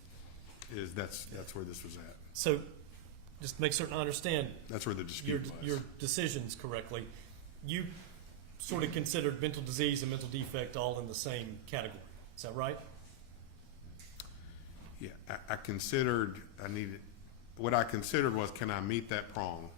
is that's where this was at. So, just to make certain I understand That's where the your dispute was. your decisions correctly, you sort of considered mental disease and mental defect all in the same category. Is that right? Yeah, I considered, what I considered was, can I meet that prong?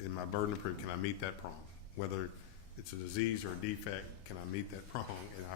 In my burden of proof, can I meet that prong? Whether it's a disease or a defect, can I meet that prong? And I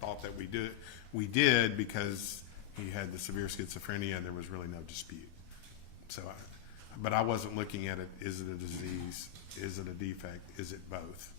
thought that we did because he had the severe schizophrenia and there was really no dispute. So, but I wasn't looking at it, is it a disease? Is it a defect? Is it both?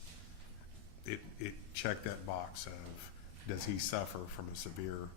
It checked that box of, does he suffer from a severe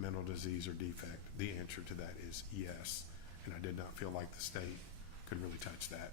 mental disease or defect? The answer to that is yes. And I did not feel like the state could really touch that,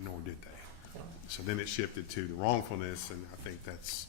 nor did they. So then it shifted to the wrongfulness, and I think that's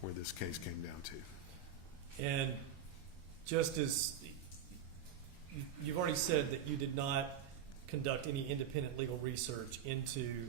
where this case came down to. And just as you've already said that you did not conduct any independent legal research into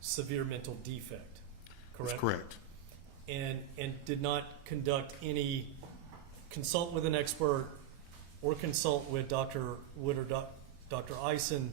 severe mental defect, correct? That's correct. And did not conduct any consult with an expert or consult with Dr. Wood or Dr. Eisen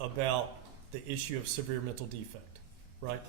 about the issue of severe mental defect, right?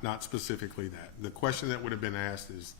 Not specifically that. The question that would have been asked is,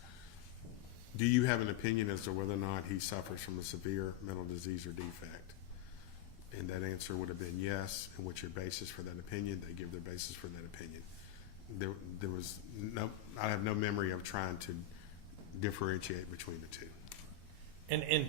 do you have an opinion as to whether or not he suffers from a severe mental disease or defect? And that answer would have been yes. And what's your basis for that opinion? They give their basis for that opinion. There was no, I have no memory of trying to differentiate between the two. And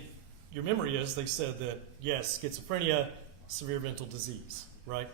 your memory is they said that, yes, schizophrenia, severe mental disease, right?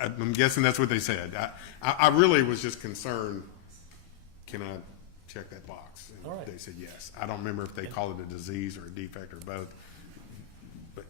I'm guessing that's what they said. I really was just concerned, can I check that box? And All right. they said yes. I don't remember if they called it a disease or a defect or both. But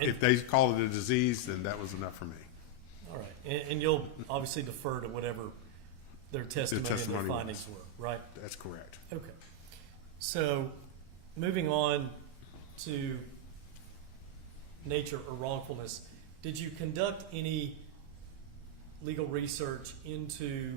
if they called it a disease, then that was enough for me. All right, and you'll obviously defer to whatever their testimony and their testimony findings were, right? That's correct. Okay. So, moving on to nature or wrongfulness, did you conduct any legal research into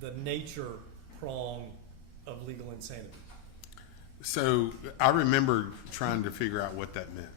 the nature prong of legal insanity? So I remember trying to figure out what that meant,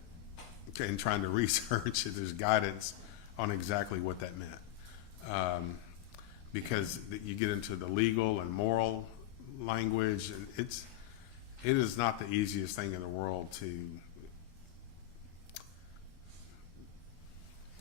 okay, and trying to research if there's guidance on exactly what that meant. Because you get into the legal and moral language, and it is not the easiest thing in the world to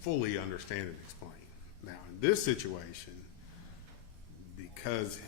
fully understand and explain. Now, in this situation, because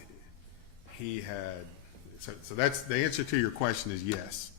he had, so that's the answer to your question is yes.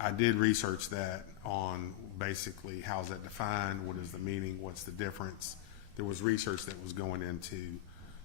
I did research that on basically how's that defined, what is the meaning, what's the difference. There was research that was going into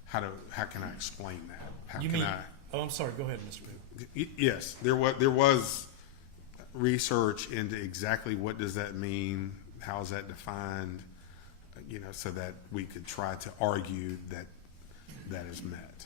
how can I explain that? How You can mean? I? Oh, I'm sorry. Go ahead, Mr. Booth. Yes, there was research into exactly what does that mean, how is that defined, so that we could try to argue that that is met.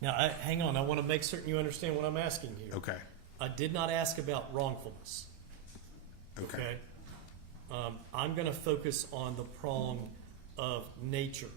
Now, hang on. I want to make certain you understand what I'm asking here. Okay. I did not ask about wrongfulness. Okay. I'm going to focus on the prong of nature.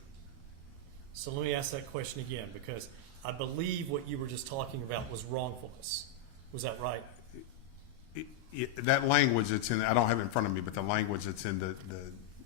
So let me ask that question again, because I believe what you were just talking about was wrongfulness. Was that right? That language that's in, I don't have it in front of me, but the language that's in the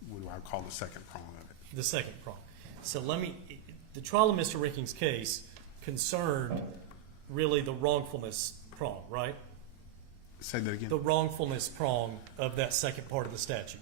what do I call the second prong of it? The second prong. So the trial of Mr. Rinking's case concerned really the wrongfulness prong, right? Say that again. The wrongfulness prong of that second part of the statute.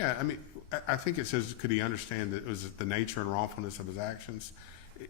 Yeah, I mean, I think it says, could he understand that it was the nature and wrongfulness of his actions?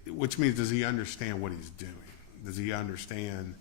Which means, does he understand what he's doing? Does he understand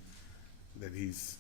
that he's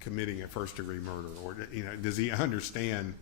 committing a first-degree murder? Or, does he understand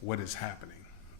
what is happening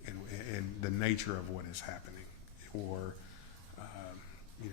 and the nature of what is happening? Or,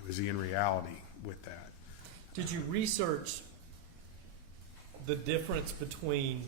is he in reality with that? Did you research the difference between,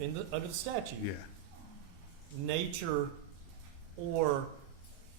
under the statute, Yeah. nature or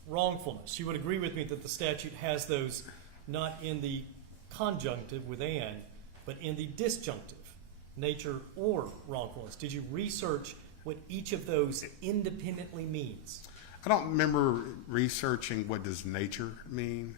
wrongfulness? You would agree with me that the statute has those not in the conjunctive with and, but in the disjunctive, nature or wrongfulness. Did you research what each of those independently means? I don't remember researching what does nature mean.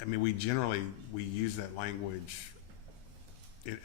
I mean, we use that language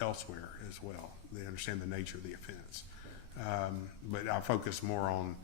elsewhere as well. They understand the nature of the offense. But I focus more on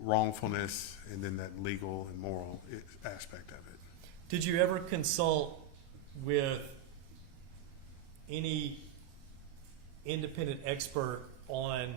wrongfulness and then that legal and moral aspect of it. Did you ever consult with any independent expert on,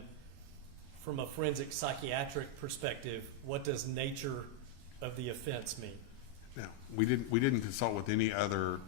from a forensic psychiatric perspective, what does nature of the offense mean? No, we didn't consult with any other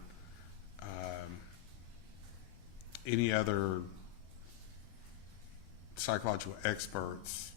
psychological experts,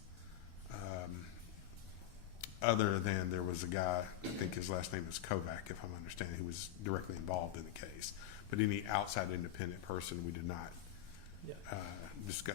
other than there was a guy, I think his last name is Kovac, if I'm understanding, who was directly involved in the case. But any outside independent person, we did not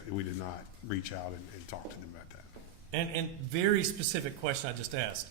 we did not reach out and talk to them about that. And very specific question I just asked.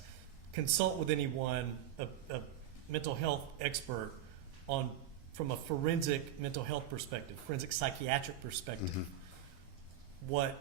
Consult with anyone, a mental health expert, from a forensic mental health perspective, forensic psychiatric perspective, what,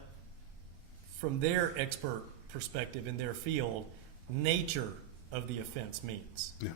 from their expert perspective in their field, nature of the offense means. No.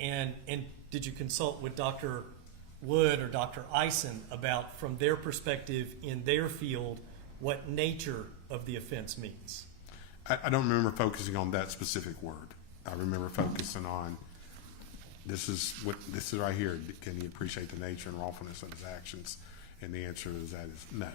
And did you consult with Dr. Wood or Dr. Eisen about, from their perspective in their field, what nature of the offense means? I don't remember focusing on that specific word. I remember focusing on this is right here. Can he appreciate the nature and wrongfulness of his actions? And the answer to that is no.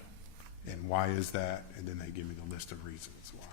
And why is that? And then they give me the list of reasons why.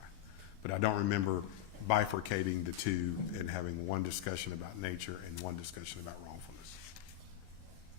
But I don't remember bifurcating the two and having one discussion about nature and one discussion about wrongfulness.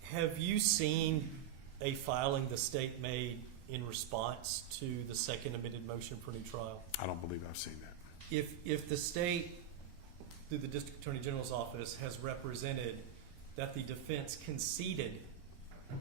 Have you seen a filing the state made in response to the second amended motion for new trial? I don't believe I've seen that. If the state, through the District Attorney General's office, has represented that the defense conceded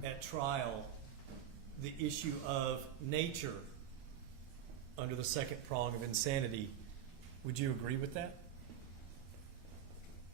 at trial the issue of nature under the second prong of insanity, would you agree with that?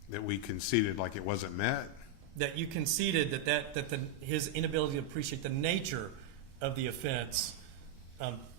That we conceded like it wasn't met? That you conceded that his inability to appreciate the nature of the offense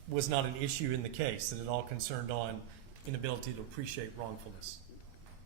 was not an issue in the case, that it all concerned on inability to appreciate wrongfulness.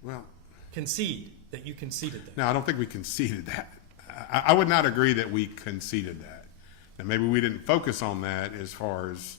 Well, That you conceded that. no, I don't think we conceded that. I would not agree that we conceded that. Now, maybe we didn't focus on that as far as,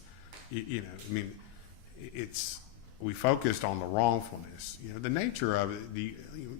we focused on the wrongfulness. The nature of it,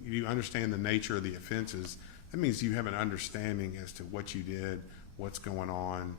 you understand the nature of the offenses. That means you have an understanding as to what you did, what's going on,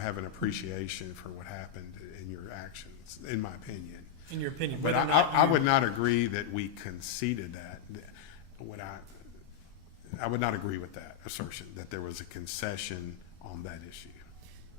have an appreciation for what happened in your actions, in my opinion. In your opinion, But I would not agree that we conceded that. I would not agree with that assertion, that there was a concession on that issue.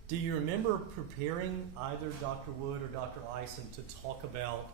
Do you remember preparing either Dr. Wood or Dr. Eisen to talk about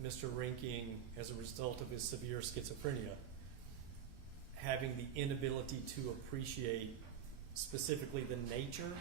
Mr. Reinking, as a result of his severe schizophrenia, having the inability to appreciate specifically the nature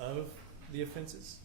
of the offenses?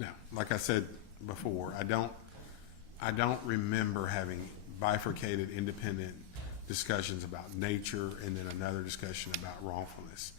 No, like I said before, I don't remember having bifurcated independent discussions about nature and then another discussion about wrongfulness.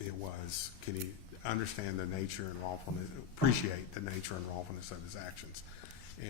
It was, can he understand the nature and wrongfulness, appreciate the nature and wrongfulness of his actions.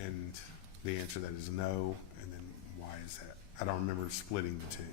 And the answer to that is no, and then why is that? I don't remember splitting the two.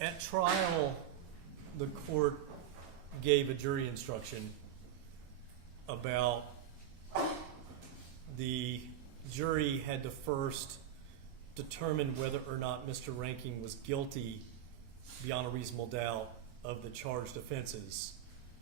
At trial, the court gave a jury instruction about the jury had to first determine whether or not Mr. Reinking was guilty beyond a reasonable doubt of the charged offenses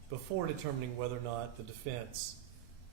before determining whether or not the defense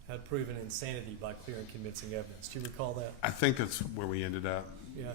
had proven insanity by clear and convincing evidence. Do you recall that? I think that's where we ended up. Yeah.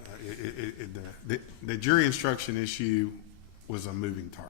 The jury instruction issue was a moving target.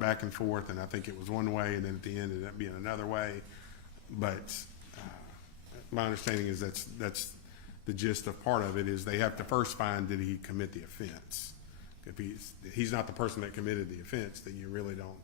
Back and forth, and I think it was one way, and then at the end it ended up being another way. But my understanding is that's the gist of part of it, is they have to first find, did he commit the offense? If he's not the person that committed the offense, then you really don't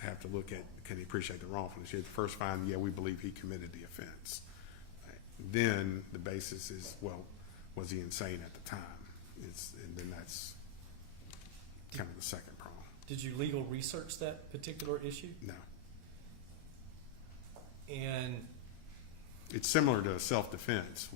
have to look at, can he appreciate the wrongfulness? You have to first find, yeah, we believe he committed the offense. Then the basis is, well, was he insane at the time? And then that's kind of the second problem. Did you legal research that particular issue? No. And It's similar to self-defense.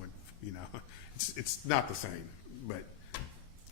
It's not the same, but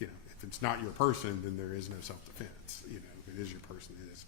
if it's not your person, then there is no self-defense. If it is your person, it is.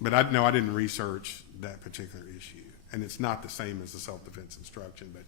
But I didn't research that particular issue, and it's not the same as the self-defense instruction. But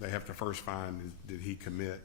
they have to first find, did he commit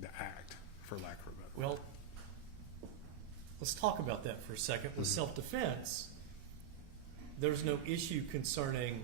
the act, for lack of a better word. well, let's talk about that for a second. With self-defense, there's no issue concerning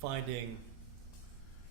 finding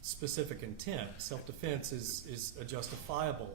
specific intent. Self-defense is a justifiable,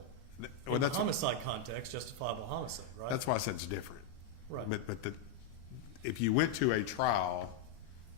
in the homicide context, justifiable homicide, right? That's why I said it's different. Right. But if you went to a trial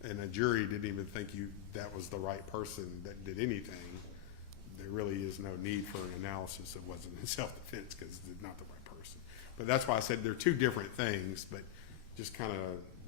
and a jury didn't even think that was the right person that did anything, there really is no need for an analysis that wasn't in self-defense, because it's not the right person. But that's why I said they're two different things, but just kind of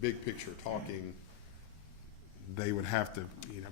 big picture talking, they would have to,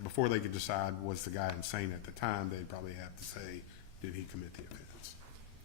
before they could decide was the guy insane at the time, they'd probably have to say, did he commit the offense?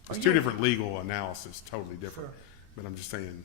It's two different legal analysis, totally different. Sure. But I'm just saying.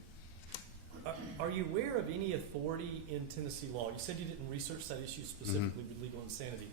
Are you aware of any authority in Tennessee law? You said you didn't research that issue specifically with legal insanity.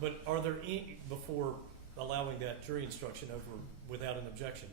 But are there any, before allowing that jury instruction over without an objection,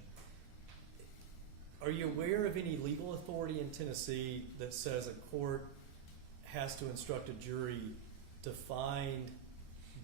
are you aware of any legal authority in Tennessee that says a court has to instruct a jury to find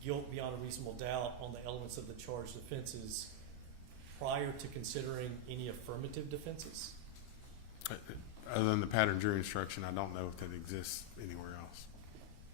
guilt beyond a reasonable doubt on the elements of the charged offenses prior to considering any affirmative defenses? Other than the pattern jury instruction, I don't know if that exists anywhere else.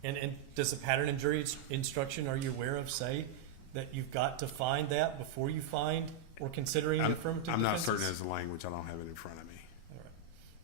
And does the pattern and jury instruction, are you aware of, say that you've got to find that before you find or consider any affirmative I'm not defenses? certain as the language. I don't have it in front of me. All right.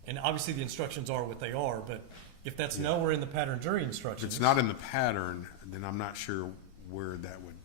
And obviously the instructions are what they are, but if that's nowhere in the pattern jury If instructions. it's not in the pattern, then I'm not sure where that would,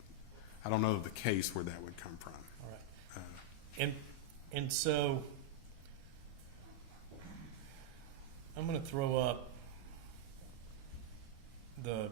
I don't know of the case where that would come from. All right. And so I'm going to throw up the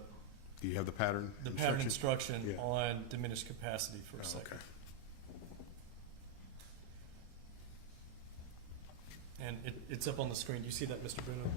Do you have the pattern? pattern instruction Yeah. on diminished capacity for a Oh, second. okay. And it's up on the screen. Do you see that, Mr. Bruno?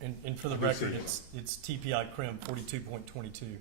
And for the I do record, see it. it's TPI CRIM 42.22.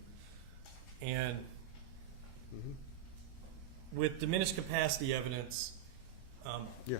And with diminished capacity evidence, Yeah.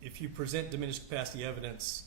if you present diminished capacity evidence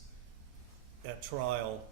at trial,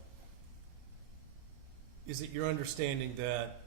is it your understanding that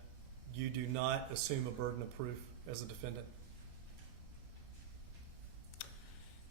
you do not assume a burden of proof as a defendant?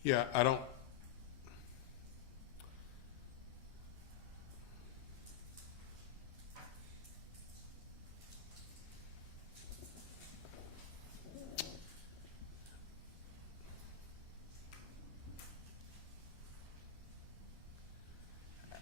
Yeah, I don't.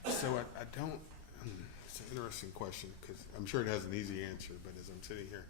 So I don't. It's an interesting question, because I'm sure it has an easy answer, but as I'm sitting here,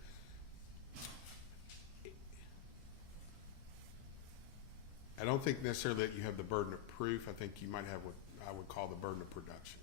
I don't think necessarily that you have the burden of proof. I think you might have what I would call the burden of production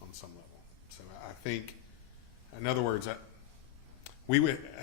on some level. So I think, in other words, I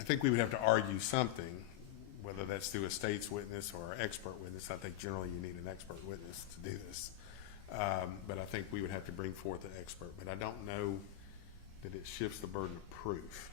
think we would have to argue something whether that's through a state's witness or an expert witness. I think generally you need an expert witness to do this. But I think we would have to bring forth an expert, but I don't know that it shifts the burden of proof.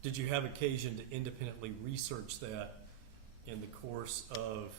Did you have occasion to independently research that in the course of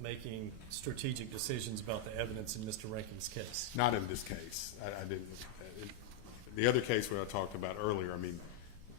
making strategic decisions about the evidence in Mr. Ranking's case? Not in this case. I didn't look at that. The other case where I talked about earlier, I mean,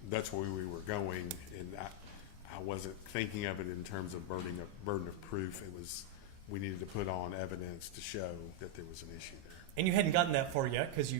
that's where we were going, and I wasn't thinking of it in terms of burden of proof. It was, we needed to put on evidence to show that there was an issue there. And you hadn't gotten that far yet because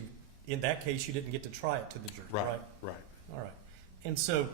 in that case, you didn't get to try it to the jury, right? Right. All right. And so,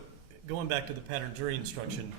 going back to the pattern jury instruction,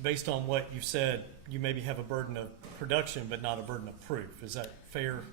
based on what you said, you maybe have a burden of production, but not a burden of proof. Is that fair,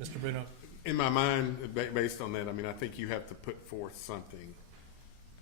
Mr. Bruno? In my mind, based on that, I mean, I think you have to put forth something.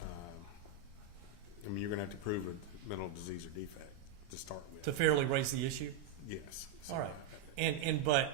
I mean, you're going to have to prove a mental disease or defect to start with. To fairly raise the issue? Yes. All right. But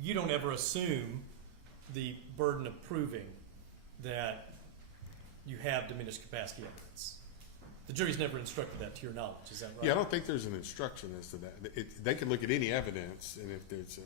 you don't ever assume the burden of proving that you have diminished capacity evidence. The jury's never instructed that to your knowledge. Is that right? Yeah, I don't think there's an instruction as to that. They can look at any evidence and if there's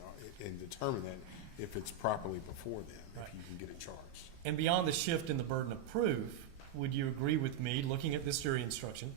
and determine that if it's properly before them, Right. if you can get it charged. And beyond the shift in the burden of proof, would you agree with me, looking at this jury instruction,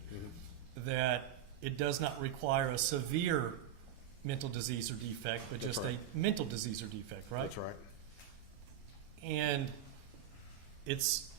that it does not require a severe mental disease or defect, but That's just right. a mental disease or defect, right? That's right. And it's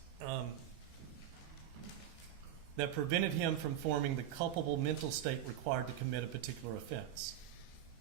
that prevented him from forming the culpable mental state required to commit a particular offense.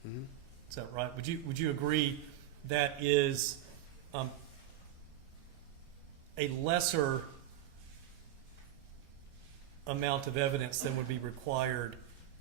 Mm-hmm. Is that right? Would you agree that is a lesser amount of evidence than would be required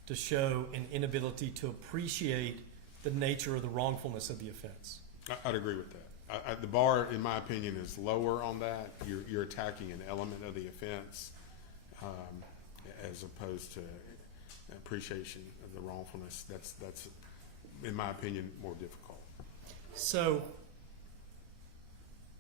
to show an inability to appreciate the nature or the wrongfulness of the offense? I'd agree with that. The bar, in my opinion, is lower on that. You're attacking an element of the offense as opposed to appreciation of the wrongfulness. That's in my opinion, more difficult. So,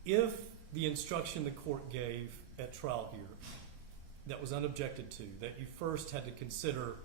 if the instruction the court gave at trial here that was unobjected to, that you first had to consider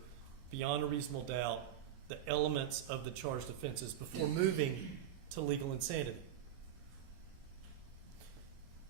beyond a reasonable doubt the elements of the charged offenses before moving to legal insanity,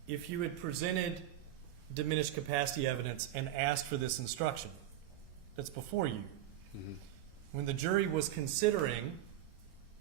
if you had presented diminished capacity evidence and asked for this instruction that's before you, when the jury was considering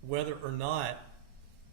whether or not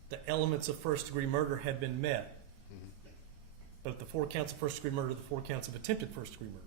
the elements of first-degree murder had been met, but the 4 counts of first-degree murder, the 4 counts of attempted first-degree murder,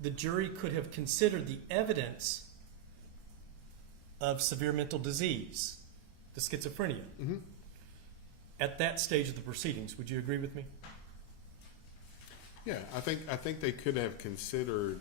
the jury could have considered the evidence of severe mental disease, the schizophrenia, at that stage of the proceedings. Would you agree with me? Yeah, I think they could have considered.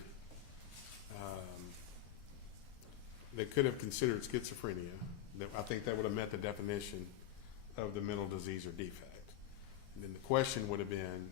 They could have considered schizophrenia. I think that would have met the definition of the mental disease or defect. And then the question would have been,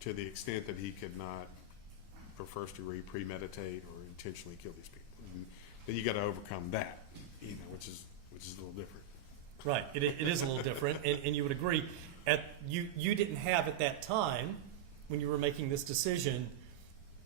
to the extent that he could not, for first degree, premeditate or intentionally kill these people. And then you got to overcome that, which is a little different. Right, it is a little different, and you would agree. You didn't have at that time, when you were making this decision,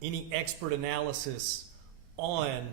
any expert analysis on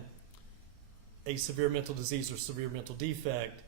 a severe mental disease or severe mental defect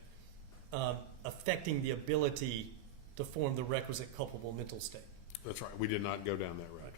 affecting the ability to form the requisite culpable mental state. That's right. We did not go down that road.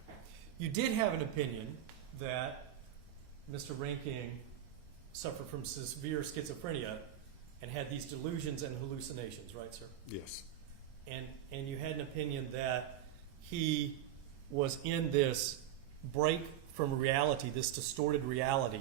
You did have an opinion that Mr. Reinking suffered from severe schizophrenia and had these delusions and hallucinations, right, sir? Yes. And you had an opinion that he was in this break from reality, this distorted reality,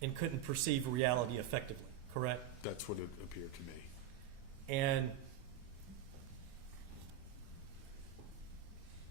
and couldn't perceive reality effectively, correct? That's what it appeared to me. And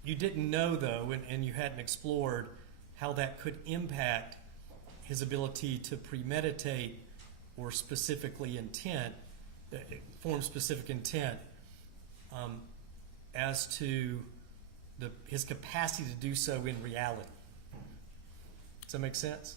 you didn't know, though, and you hadn't explored how that could impact his ability to premeditate or specifically form specific intent as to his capacity to do so in reality. Does that make sense?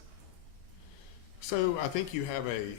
So I think you have a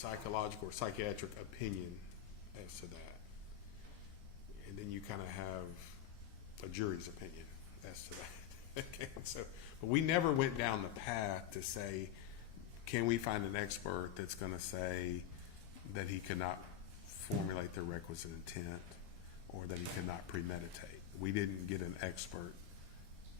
psychological or psychiatric opinion as to that. And then you kind of have a jury's opinion as to that. Okay, so, but we never went down the path to say, can we find an expert that's going to say that he could not formulate the requisite intent or that he could not premeditate? We didn't get an expert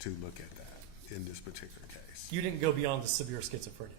to look at that in this particular case. You didn't go beyond the severe schizophrenia,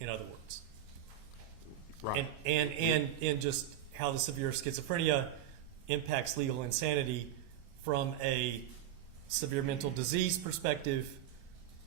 in other words. Right. And just how the severe schizophrenia impacts legal insanity from a severe mental disease perspective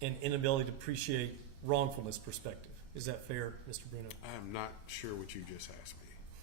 and inability to appreciate wrongfulness perspective. Is that fair, Mr. Bruno? I'm not sure what you just asked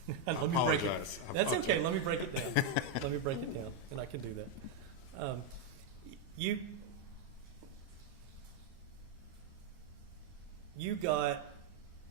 me. Let I me break it. apologize. I That's okay. apologize. Let me break it down. Let me break it down, and I can do that.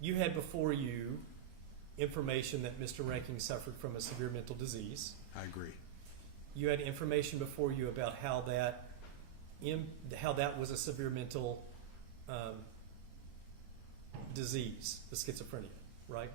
You had before you information that Mr. Reinking suffered from a severe mental disease. I agree. You had information before you about how that was a severe mental disease, the schizophrenia, right?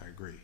I agree.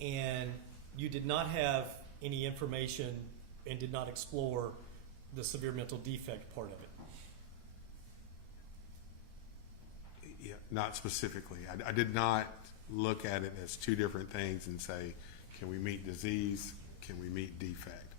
And you did not have any information and did not explore the severe mental defect part of it. Yeah, not specifically. I did not look at it as two different things and say, can we meet disease? Can we meet defect?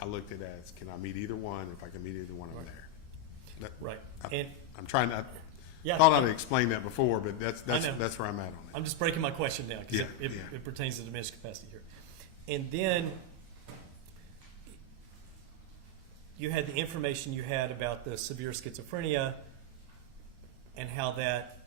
I looked at it as, can I meet either one? If I can meet either one, I'm there. Right. I'm trying to. Yeah, thought I'd explained that before, but that's know. That's where I'm at on it. I'm just breaking my question down because Yeah, it pertains to diminished capacity here. And then you had the information you had about the severe schizophrenia and how that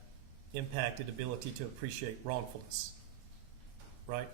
impacted ability to appreciate wrongfulness, right?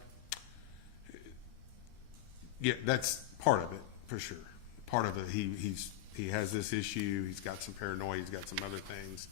Yeah, that's part of it for sure. Part of it, he has this issue. He's got some paranoia. He's got some other things.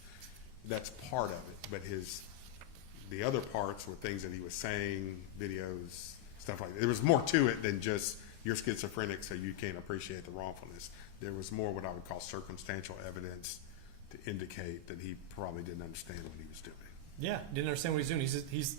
That's part of it. But the other parts were things that he was saying, videos, stuff like that. There was more to it than just you're schizophrenic, so you can't appreciate the wrongfulness. There was more what I would call circumstantial evidence to indicate that he probably didn't understand what he was doing. Yeah, didn't understand what he's doing.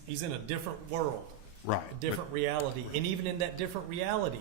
He's in a different world, Right. a different reality, and even in that different reality,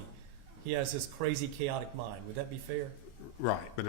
he has this crazy, chaotic mind. Would that be fair? Right, but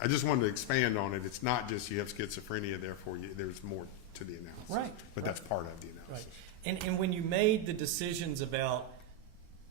I just wanted to expand on it. It's not just you have schizophrenia, therefore there's more to the analysis. Right, But that's part of the Right. analysis. And when you made the decisions about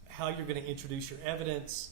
how you're going to introduce your evidence,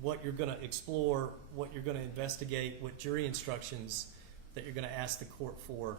what you're going to explore, what you're going to investigate, what jury instructions that you're going to ask the court for,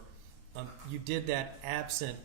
you did that absent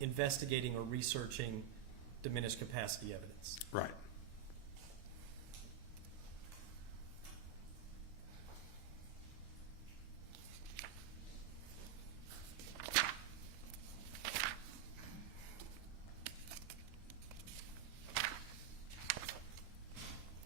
investigating or researching diminished capacity evidence. Right.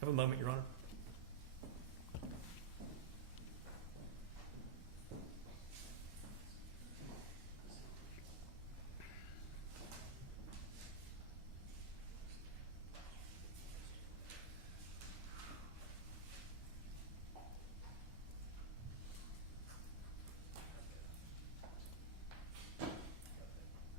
Have a moment, Your Honor.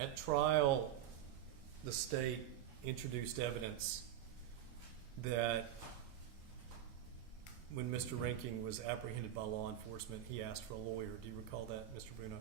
At trial, the state introduced evidence that when Mr. Reinking was apprehended by law enforcement, he asked for a lawyer. Do you recall that, Mr. Bruno?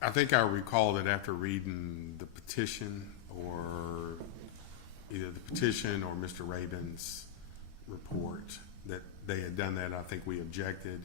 I think I recall that after reading the petition, or either the petition or Mr. Rabin's report, that they had done that. I think we objected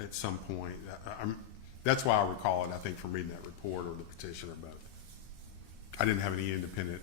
at some point. That's why I recall it, I think, from reading that report or the petition or both. I didn't have any independent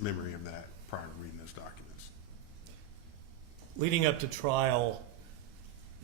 memory of that prior to reading those documents. Leading up to trial,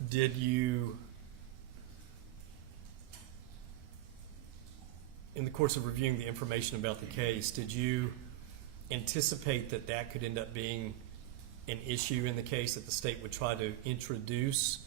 did you, in the course of reviewing the information about the case, did you anticipate that that could end up being an issue in the case, that the state would try to introduce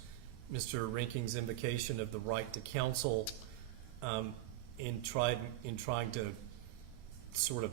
Mr. Reinking's invocation of the right to counsel in trying to sort of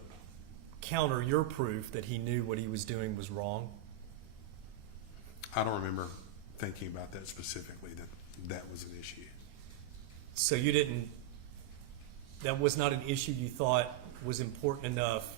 counter your proof that he knew what he was doing was wrong? I don't remember thinking about that specifically, that was an issue. So you didn't, that was not an issue you thought was important enough,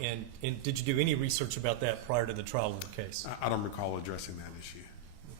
and did you do any research about that prior to the trial of the case? I don't recall addressing that issue.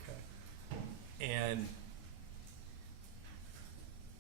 Okay. And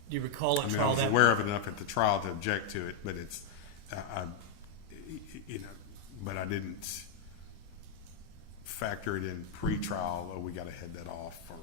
do you recall I at mean, I trial was that? aware of it enough at the trial to object to it, but it's, but I didn't factor it in pre-trial, we gotta head that off or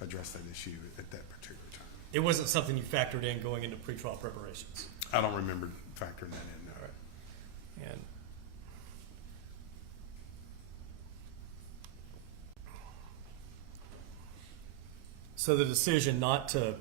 address that issue at that particular time. It wasn't something you factored in going into pretrial preparations? I don't remember factoring that in, no. And so the decision not to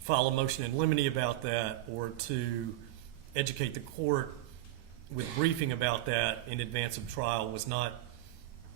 file a motion in limine about that, or to educate the court with briefing about that in advance of trial, was not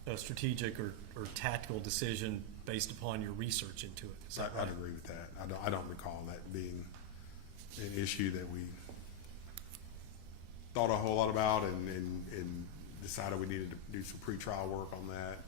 a strategic or tactical decision based upon your research into it. Is that right? I'd agree with that. I don't recall that being an issue that we thought a whole lot about and decided we needed to do some pretrial work on that.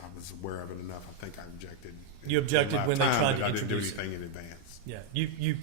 I was aware of it enough. I think I objected. You objected when they tried to I didn't do introduce it. anything in advance. Yeah, you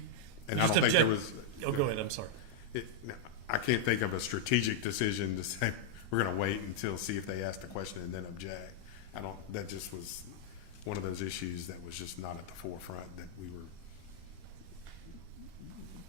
And I just don't think there object- was. Oh, go ahead, I'm sorry. I can't think of a strategic decision to say, we're gonna wait until, see if they ask the question and then object. That just was one of those issues that was just not at the forefront, that we were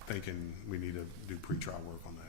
thinking we need to do pretrial work on that.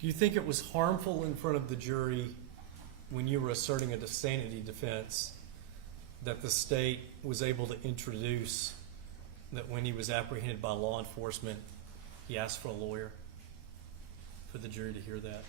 Do you think it was harmful in front of the jury when you were asserting a insanity defense that the state was able to introduce that when he was apprehended by law enforcement, he asked for a lawyer, for the jury to hear that?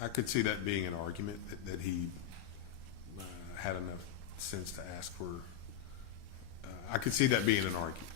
I could see that being an argument, that he had enough sense to ask for, I could see that being an argument.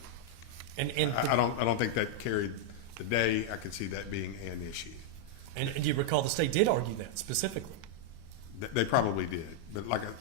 And I don't think that carried the day. I could see that being an issue. and do you recall the state did argue that specifically? They probably did, but there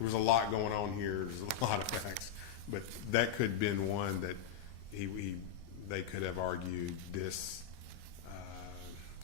was a lot going on here. There's a lot of facts, but that could have been one that they could have argued this,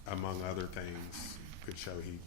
among other things, could show he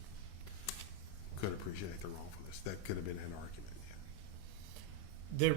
could appreciate the wrongfulness. That could have been an argument. Yeah. There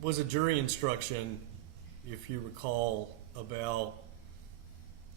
was a jury instruction, if you recall, about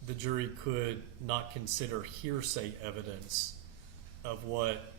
the jury could not consider hearsay evidence of what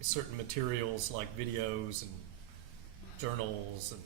certain materials like videos and journals and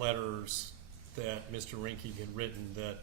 letters that Mr. Reinking had written, that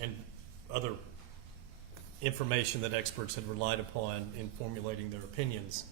and other information that experts had relied upon in formulating their opinions,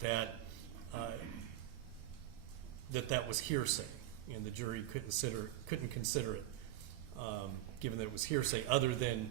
that that was hearsay, and the jury couldn't consider it, given that it was hearsay, other than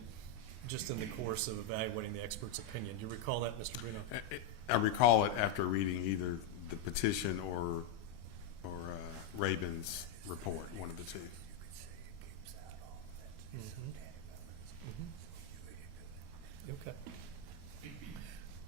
just in the course of evaluating the expert's opinion. Do you recall that, Mr. Bruno? I recall it after reading either the petition or Rabin's report, one of the two. Okay.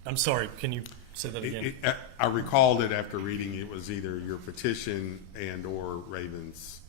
I'm sorry, can you say that again? I recalled it after reading it was either your petition and or Rabin's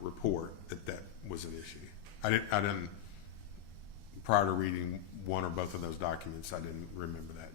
report that was an issue. I didn't, prior to reading one or both of those documents, I didn't remember that.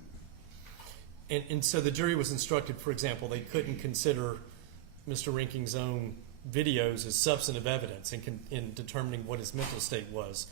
And so the jury was instructed, for example, they couldn't consider Mr. Reinking's own videos as substantive evidence in determining what his mental state was,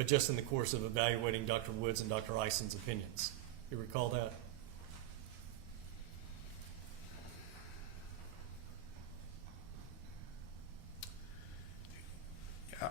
but just in the course of evaluating Dr. Wood's and Dr. Ison's opinions. You recall that?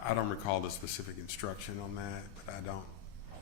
I don't recall the specific instruction on that, but I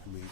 mean,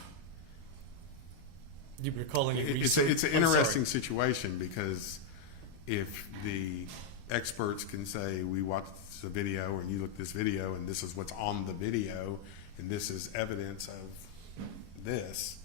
Do you recall any it's research? an I'm sorry. interesting situation because if the experts can say, we watched the video and you look at this video and this is what's on the video and this is evidence of this,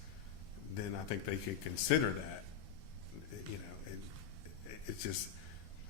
then I think they could consider that. You know, it's just,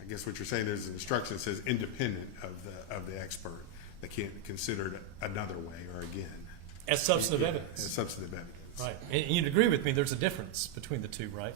I guess what you're saying, there's an instruction that says independent of the expert. They can't consider it another way or again. As substantive Yeah, evidence. As substantive evidence. Right. And you'd agree with me, there's a difference between the two, right?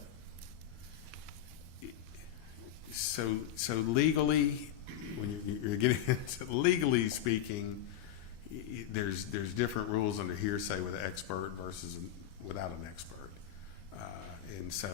So legally, when you're getting into legally speaking, there's different rules under hearsay with an expert versus without an expert. And so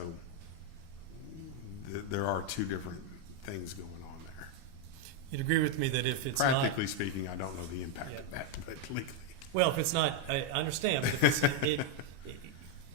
there are two different things going on there. You'd agree with me that if it's not, Practically speaking, I don't know the impact of that, but legally. well, if it's not, I understand, but if it's,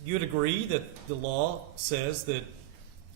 you would agree that the law says that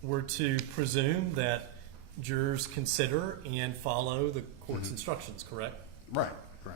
we're to presume that jurors consider and follow the court's instructions, correct? Right,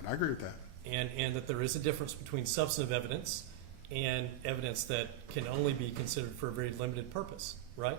I agree with that. And that there is a difference between substantive evidence and evidence that can only be considered for a very limited purpose, right?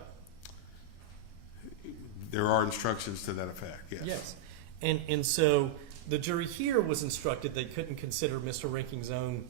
There are instructions to that effect, yes. Yes. And so the jury here was instructed they couldn't consider Mr. Reinking's own,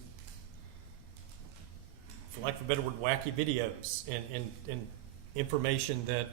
for lack of a better word, wacky videos and information that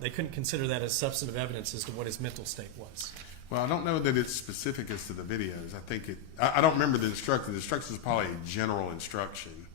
they couldn't consider that as substantive evidence as to what his mental state was. Well, I don't know that it's specific as to the videos. I think I don't remember the instruction. The instruction is probably a general instruction.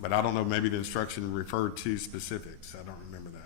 But I don't know, maybe the instruction referred to specifics. I don't remember that.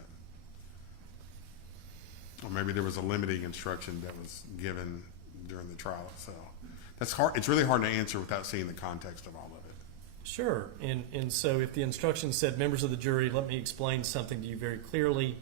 Or maybe there was a limiting instruction that was given during the trial itself. That's hard. It's really hard to answer without seeing the context of all of it. Sure, and so if the instruction said, members of the jury, let me explain something to you very clearly.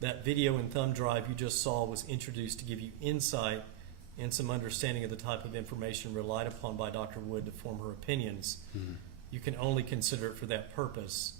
That video and thumb drive you just saw was introduced to give you insight and some understanding of the type of information relied upon by Dr. Wood to form her opinions. You can only consider it for that purpose,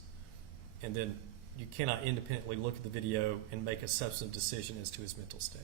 and then you cannot independently look at the video and make a substantive decision as to his mental state.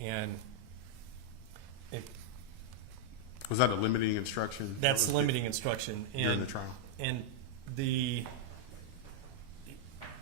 And Was that a limiting instruction? that's the limiting instruction. During the trial? And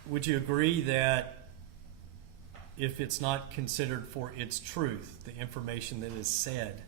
would you agree that if it's not considered for its truth, the information that is said,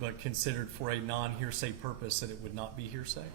but considered for a non-hearsay purpose, that it would not be hearsay?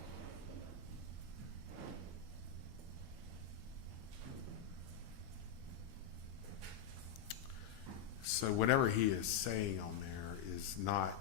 So whatever he is saying on there is not,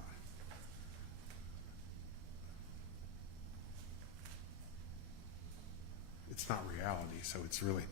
it's not reality, so it's really,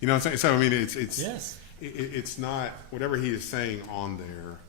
you know what I'm saying? So I mean, it's Yes. it's not, whatever he is saying on there,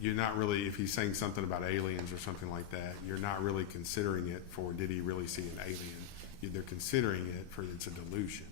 you're not really, if he's saying something about aliens or something like that, you're not really considering it for, did he really see an alien? They're considering it for, it's a delusion.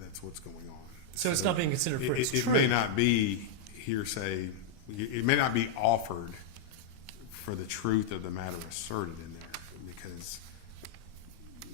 That's what's going on. So it's not being considered for its It truth. may not be hearsay, it may not be offered for the truth of the matter asserted in there, because,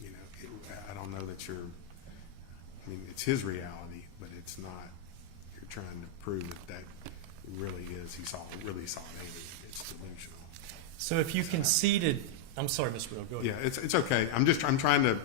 you know, I don't know that I mean, it's his reality, but it's not, you're trying to prove that really is, really saw an alien, it's delusional. So if you conceded, I'm sorry, Mr. Real, go ahead. Yeah, it's okay, I'm trying to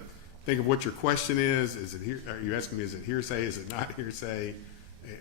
think of what your question is it here, are you asking me, is it hearsay, is it not hearsay,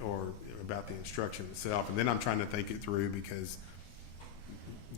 or about the instruction itself? And then I'm trying to think it through, because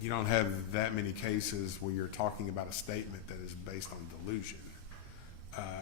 you don't have that many cases where you're talking about a statement that is based on delusion,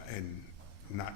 and not,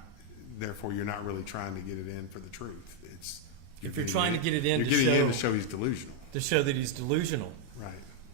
therefore you're not really trying to get it in for the truth. It's, If you're trying to get it in you're to getting in show, to show he's delusional, to show that he's delusional, right?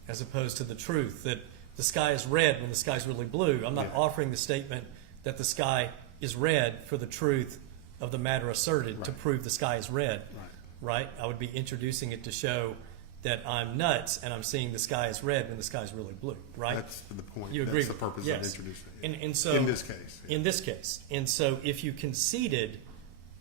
as opposed to the truth, that the sky is red when the sky's really blue. I'm not Yeah. offering the statement that the sky is red for the truth of the matter asserted to Right. prove the sky is red, Right. right? I would be introducing it to show that I'm nuts and I'm seeing the sky is red when the sky's really blue, right? That's the point. You agree That's the with- purpose yes. of introducing it. And so In this case. in this case. And so if you conceded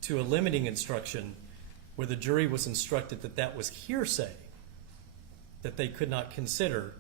to a limiting instruction where the jury was instructed that that was hearsay, that they could not consider,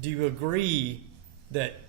do you agree that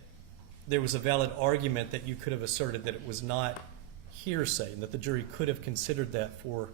there was a valid argument that you could have asserted that it was not hearsay and that the jury could have considered that for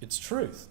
its truth,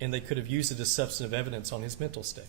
and they could have used it as substantive evidence on his mental state?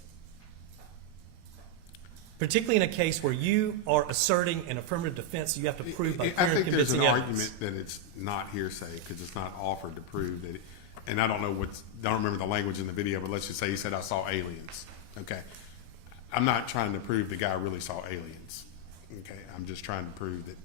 Particularly in a case where you are asserting an affirmative defense, you have to prove by I clear and think there's convincing an evidence. argument that it's not hearsay because it's not offered to prove that. And I don't remember the language in the video, but let's just say he said, "I saw aliens." Okay, I'm not trying to prove the guy really saw aliens. Okay, I'm just trying to prove that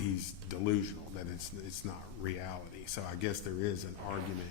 he's delusional, that it's not reality. So I guess there is an argument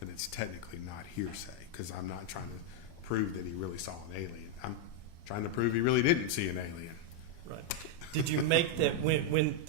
that it's technically not hearsay because I'm not trying to prove that he really saw an alien. I'm trying to prove he really didn't see an alien. Right. Did you make that, when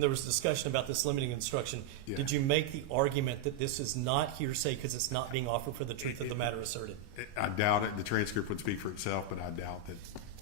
there was discussion about this limiting instruction, Yeah. did you make the argument that this is not hearsay because it's not being offered for the truth of the matter asserted? I doubt it. The transcript would speak for itself, but I doubt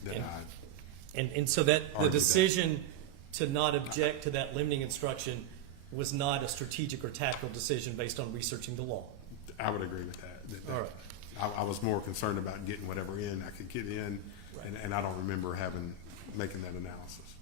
that And- I. And so that the Argued that. decision to not object to that limiting instruction was not a strategic or tactical decision based on researching the law. I would agree with that. All right. I was more concerned about getting whatever in I could get in, Right. and I don't remember making that analysis.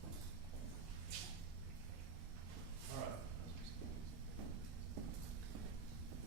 All right.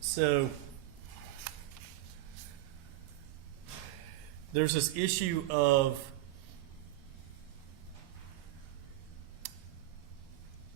So there's this issue of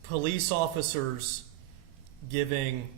police officers giving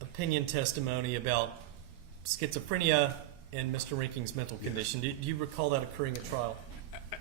opinion testimony about schizophrenia and Mr. Rinking's mental condition. Do you recall that occurring at trial?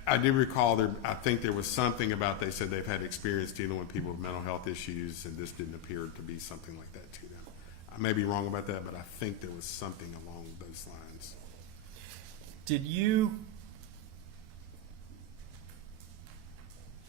I do recall I think there was something about they said they've had experience dealing with people with mental health issues, and this didn't appear to be something like that to them. I may be wrong about that, but I think there was something along those lines. Did you,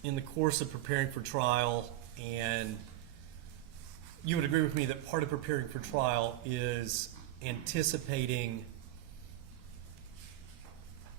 in the course of preparing for trial, and you would agree with me that part of preparing for trial is anticipating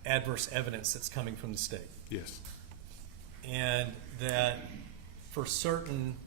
adverse evidence that's coming from the state, Yes. and that for certain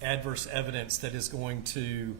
adverse evidence that is going to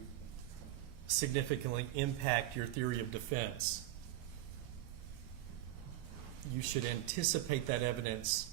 significantly impact your theory of defense, you should anticipate that evidence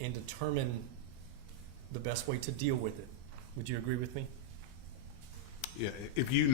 and determine the best way to deal with it. Would you agree with me? Yeah, if you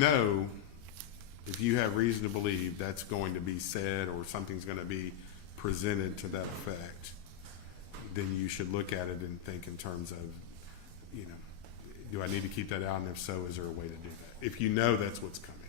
have reason to believe that's going to be said or something's going to be presented to that effect, then you should look at it and think in terms of, do I need to keep that out? And if so, is there a way to do that? If you know that's what's coming.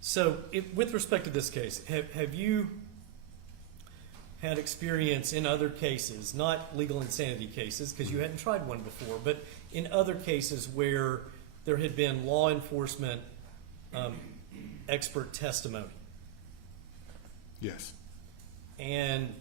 So, with respect to this case, have you had experience in other cases, not legal insanity cases, because you hadn't tried one before, but in other cases where there had been law enforcement expert testimony? Yes. And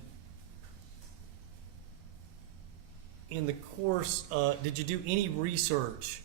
in the course, did you do any research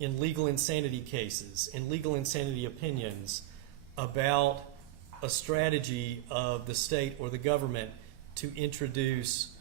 in legal insanity cases, in legal insanity opinions, about a strategy of the state or the government to introduce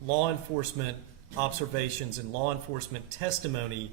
law enforcement observations and law enforcement testimony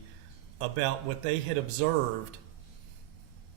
about what they had observed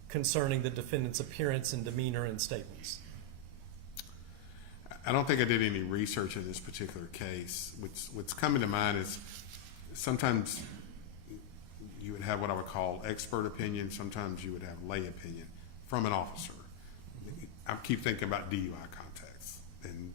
concerning the defendant's appearance and demeanor and statements? I don't think I did any research in this particular case. What's coming to mind is sometimes you would have what I would call expert opinion. Sometimes you would have lay opinion from an officer. I keep thinking about DUI contexts, and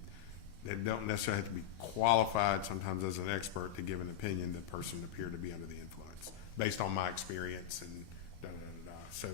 they don't necessarily have to be qualified sometimes as an expert to give an opinion that person appeared to be under the influence based on my experience and da-da-da-da-da. So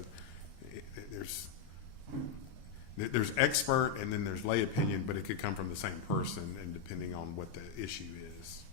there's expert and then there's lay opinion, but it could come from the same person and depending on what the issue is.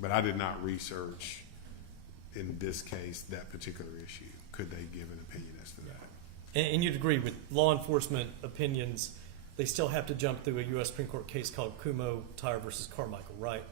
But I did not research in this case that particular issue. Could they give an opinion as to that? And you'd agree with law enforcement opinions, they still have to jump through a U.S. Supreme Court case called Kumo, Tire versus Carmichael, right?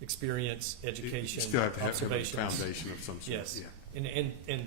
Experience, education, You still have to have a observations. foundation of some sort. Yes. Yeah. And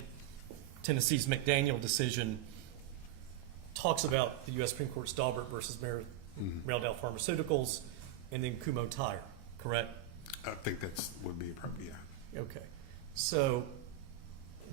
Tennessee's McDaniel decision talks about the U.S. Supreme Court's Daubert versus Merrelldale Pharmaceuticals, and then Kumo Tire, correct? I think that's would be appropriate. Yeah. Okay. So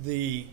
the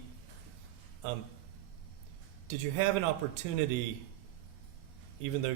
Did you have an opportunity, even though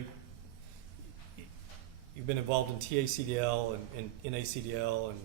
you've been involved in TACDL and NACDL and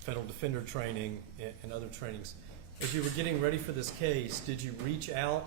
federal defender training and other trainings, as you were getting ready for this case, did you reach out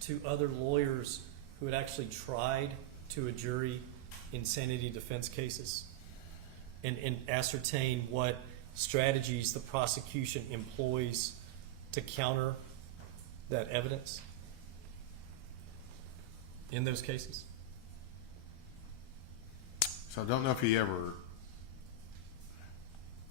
to other lawyers who had actually tried to a jury insanity defense cases and ascertain what strategies the prosecution employs to counter that evidence in those cases? So I don't know if he ever,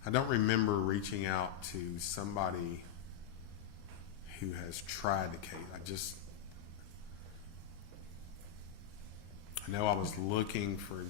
I don't remember reaching out to somebody who has tried the case. I know I was looking for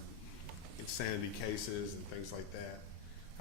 insanity cases and things like that.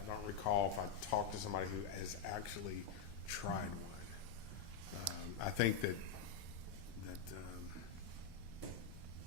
I don't recall if I talked to somebody who has actually tried one. I think that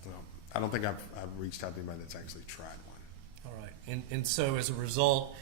well, I don't think I've reached out to anybody that's actually tried one. All right. And so as a result,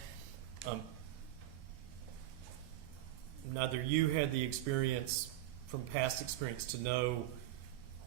neither you had the experience from past experience to know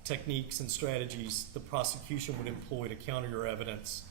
techniques and strategies the prosecution would employ to counter your evidence,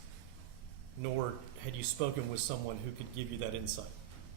nor had you spoken with someone who could give you that insight.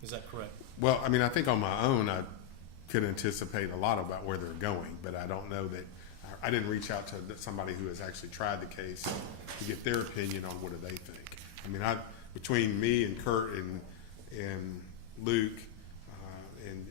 Is that correct? Well, I mean, I think on my own, I could anticipate a lot about where they're going, but I don't know that, I didn't reach out to somebody who has actually tried the case to get their opinion on what do they think. I mean, between me and Kurt and Luke, and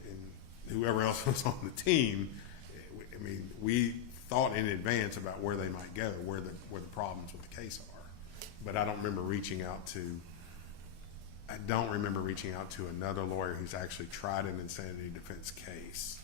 whoever else was on the team, I mean, we thought in advance about where they might go, where the problems with the case are. But I don't remember reaching out to another lawyer who's actually tried an insanity defense case.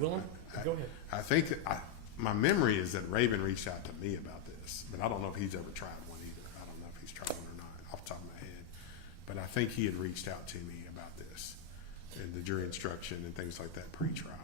Willem, go ahead. I think that my memory is that Raven reached out to me about this, but I don't know if he's ever tried one either. I don't know if he's tried one or not off the top of my head. But I think he had reached out to me about this and the jury instruction and things like that pre-trial.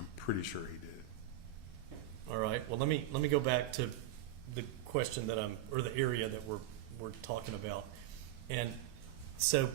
I'm pretty sure he did. All right. Well, let me go back to the question that or the area that we're talking about. And so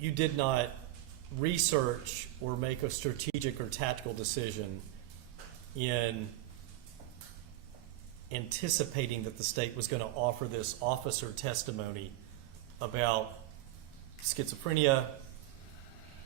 you did not research or make a strategic or tactical decision in anticipating that the state was going to offer this officer testimony about schizophrenia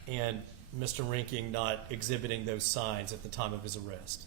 and Mr. Reinking not exhibiting those signs at the time of his arrest.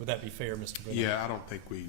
Would that be fair, Mr. Brennan? Yeah, I don't think we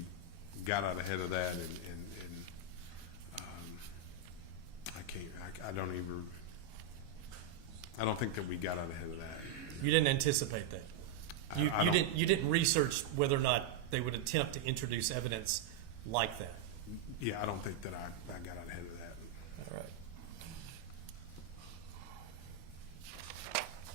got out ahead of that, and I don't think that we got out ahead of that. You didn't anticipate that. You didn't research whether or not they would attempt to introduce evidence like that. Yeah, I don't think that I got out ahead of that. All right.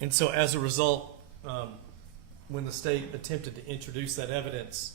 And so as a result, when the state attempted to introduce that evidence,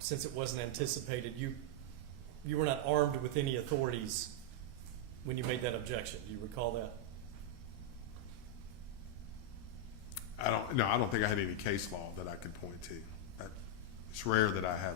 since it wasn't anticipated, you were not armed with any authorities when you made that objection. Do you recall that? I don't think I had any case law that I could point to. It's rare that I have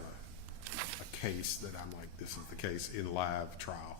a case that I'm like, this is the case in live trial.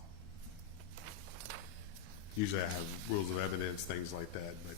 Usually I have rules of evidence, things like that, but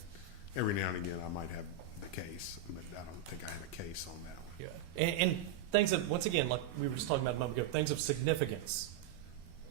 every now and again I might have the case, but I don't think I had a case on that one. Yeah. And things that, once again, like we were just talking about a moment ago, things of significance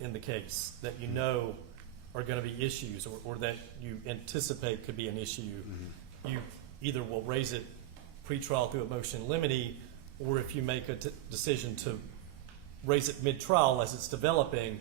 in the case that you know are going to be issues or that you anticipate could be an issue. Mm-hmm. You either will raise it pre-trial through a motion in limine, or if you make a decision to raise it mid-trial as it's developing,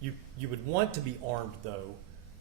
you would want to be armed, though,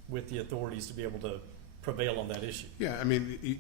with the authorities to be able to prevail on that issue. Yeah, I mean,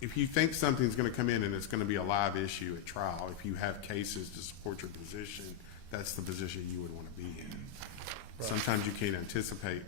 if you think something's going to come in and it's going to be a live issue at trial, if you have cases to support your position, that's the position you would want to be in. Right. Sometimes you can't anticipate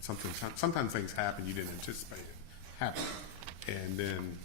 something. Sometimes things happen you didn't anticipate it happen, and then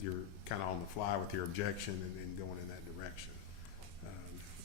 you're kind of on the fly with your objection and going in that direction.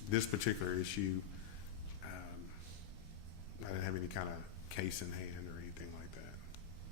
This particular issue, I didn't have any kind of case in hand or anything like that.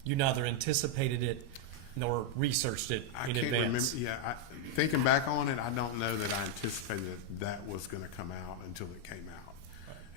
You neither anticipated it nor researched it in advance. Remember. Yeah, thinking back on it, I don't know that I anticipated that was going to come out until it came out.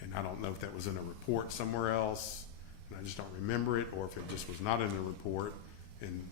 And I don't know if that was in a report somewhere else, and I just don't remember it, or if it just was not in the report, and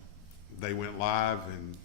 they went live and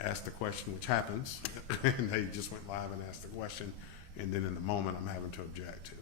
asked the question, which happens, and they just went live and asked the question, and then in the moment, I'm having to object to it.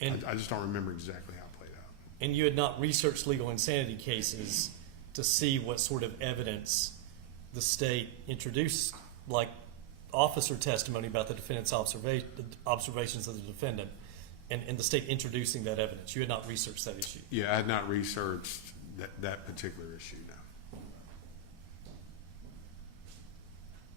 And, I just don't remember exactly how it played out. and you had not researched legal insanity cases to see what sort of evidence the state introduced, like officer testimony about the defendant's observations of the defendant, and the state introducing that evidence. You had not researched that issue. Yeah, I had not researched that particular issue, no.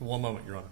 One moment, Your Honor.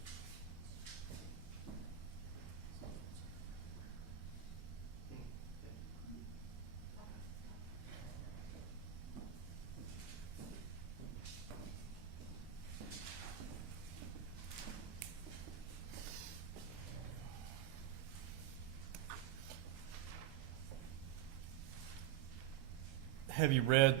Have you read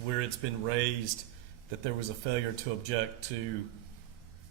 where it's been raised that there was a failure to object to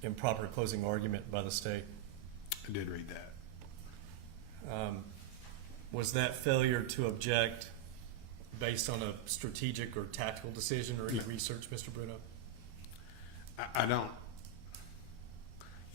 improper closing argument by the state? I did read that. Was that failure to object based on a strategic or tactical decision or any No. research, Mr. Bruno? I don't,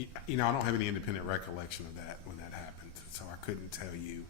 I don't have any independent recollection of that when that happened, so I couldn't tell you.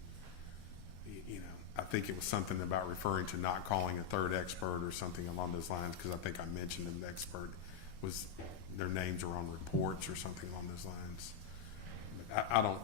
I think it was something about referring to not calling a third expert or something along those lines, because I think I mentioned an expert was, their names are on reports or something along those lines. But I don't,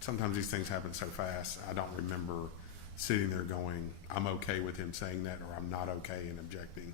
sometimes these things happen so fast, I don't remember sitting there going, I'm okay with him saying that, or I'm not okay in objecting.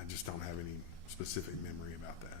I just don't have any specific memory about that.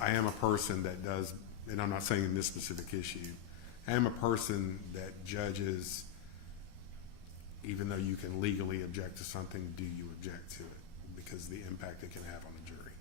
I am a person that does, and I'm not saying in this specific issue, I am a person that judges, even though you can legally object to something, do you object to it? Because the impact it can have on the jury.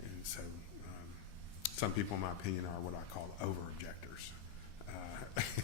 And so, some people, in my opinion, are what I call over-objectors.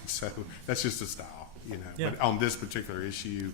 So that's just a style, Yeah. But on this particular issue,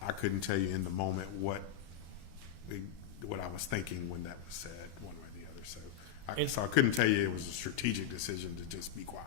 I couldn't tell you in the moment what I was thinking when that was said, one way or the other. So I couldn't tell you it was a strategic decision to just be quiet,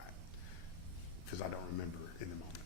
because I don't remember in the moment.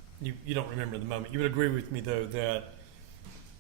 You don't remember the moment. You would agree with me, though, that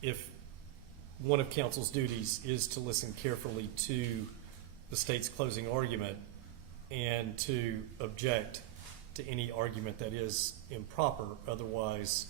if one of counsel's duties is to listen carefully to the state's closing argument and to object to any argument that is improper, otherwise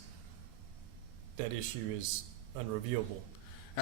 that issue is unreviewable.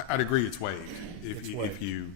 I'd agree it's waived. It's waived. If you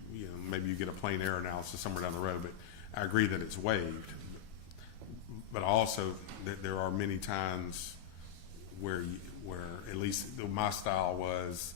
maybe you get a plain error analysis somewhere down the road, but I agree that it's waived. But also that there are many times where at least my style was,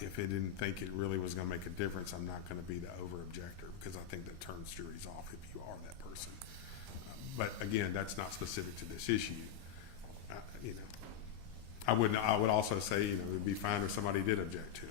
if it didn't think it really was going to make a difference, I'm not going to be the over-objector, because I think that turns juries off if you are that person. But again, that's not specific to this issue. I would also say, it would be fine if somebody did object to it.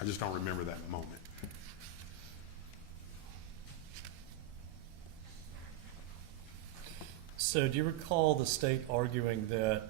I just don't remember that moment. So do you recall the state arguing that,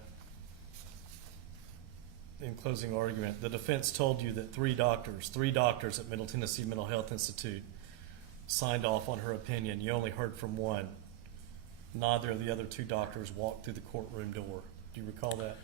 in closing argument, the defense told you that three doctors at Middle Tennessee Mental Health Institute signed off on her opinion. You only heard from one. Neither of the other two doctors walked through the courtroom door. Do you recall that?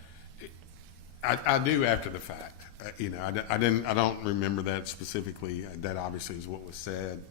I do after the fact. I don't remember that specifically. That obviously is what was said.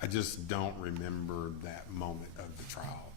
I just don't remember that moment of the trial.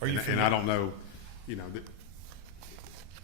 Are you And I don't know, you know,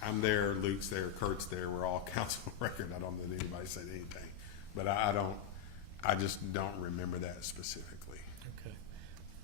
I'm there, Luke's there, Kurt's there, we're all counsel record, I don't know that anybody said anything. But I just don't remember that specifically, Okay.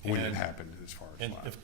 when it And- happened as far as And, live.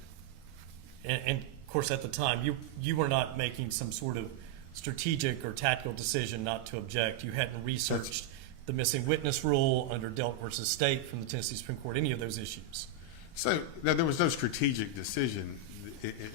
and of course, at the time, you were not making some sort of strategic or tactical decision not to object. You hadn't researched the missing witness rule under Delk versus State from the Tennessee Supreme Court, any of those issues. So there was no strategic decision.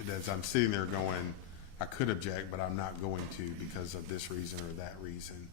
As I'm sitting there going, I could object, but I'm not going to because of this reason or that reason.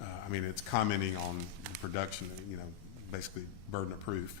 I mean, it's commenting on production, you know, basically burden of proof,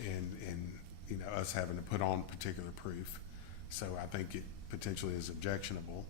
and you know, us having to put on particular proof. So I think it potentially is objectionable,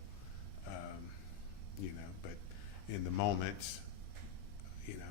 you know. But in the moment, you know,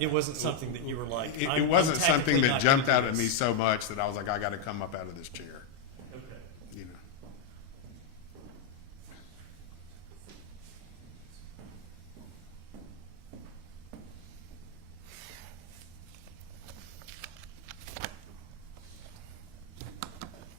It wasn't something that you were like, I'm it wasn't something tactically that not jumped gonna out do at me this. so much that I was like, I got to come up out of this chair, Okay. you know.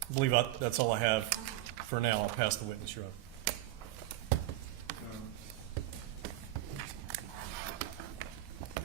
I believe that's all I have for now. I'll pass the witness, Your Honor.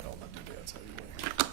I'll not do that, so anyway.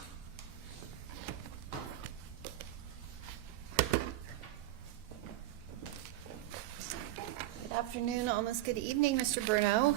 Good afternoon, almost good evening, Mr. Bruno.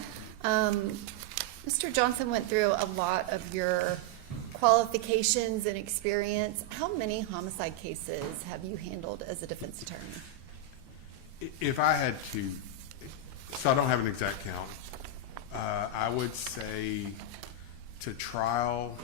Mr. Johnson went through a lot of your qualifications and experience. How many homicide cases have you handled as a defense attorney? If I had to, so I don't have an exact count, I would say to trial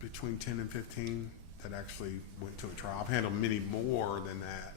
between 10 and 15 that actually went to a trial. I've handled many more than that,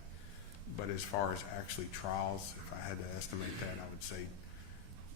but as far as actually trials, if I had to estimate that, I would say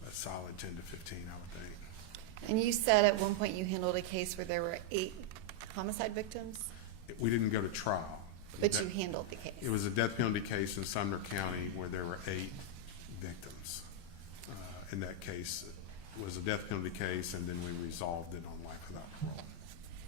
a solid 10 to 15, I would think. And you said at one point you handled a case where there were 8 homicide victims, We didn't go to trial. but That- you handled the case. It was a death penalty case in Sumner County where there were 8 victims. In that case, it was a death penalty case, and then we resolved it on life without parole.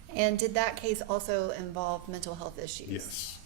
And did that case also involve mental health issues? Yes.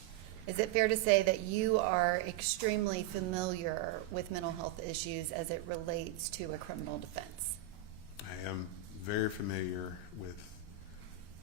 Is it fair to say that you are extremely familiar with mental health issues as it relates to a criminal defense? I am very familiar with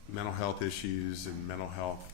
mental health issues and mental health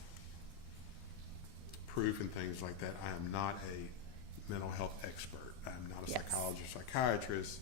proof and things like that. I am not a mental health expert. I'm not a Yes. psychologist, psychiatrist,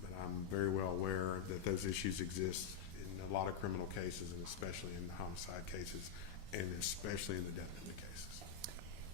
but I'm very well aware that those issues exist in a lot of criminal cases, and especially in the homicide cases, and especially in the death penalty cases.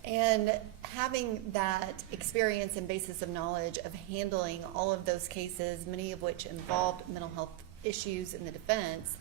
And having that experience and basis of knowledge of handling all of those cases, many of which involved mental health issues in the defense,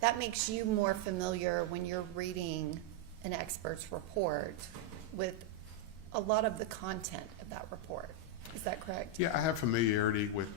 that makes you more familiar when you're reading an expert's report with a lot of the content of that report. Is that correct? Yeah, I have familiarity with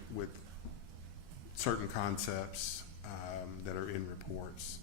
certain concepts that are in reports,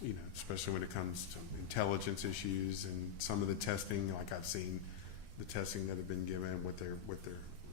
you know, especially when it comes to intelligence issues and some of the testing. Like I've seen the testing that have been given,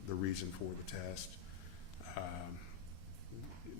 the reason for the test.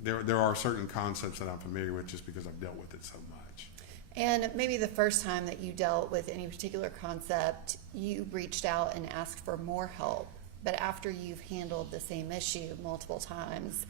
There are certain concepts that I'm familiar with just because I've dealt with it so much. And maybe the first time that you dealt with any particular concept, you reached out and asked for more help. But after you've handled the same issue multiple times,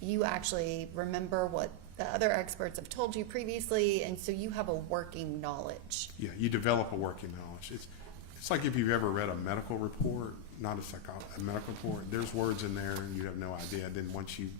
you actually remember what the other experts have told you previously, and so you have a working knowledge. Yeah, you develop a working knowledge. It's like if you've ever read a medical report, not a medical report. There's words in there and you have no idea. Then once you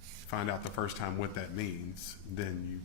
find out the first time what that means, then you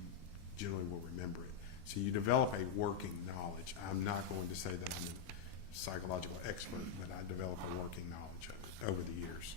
generally will remember it. So you develop a working knowledge. I'm not going to say that I'm a psychological expert, but I develop a working knowledge of it over the years.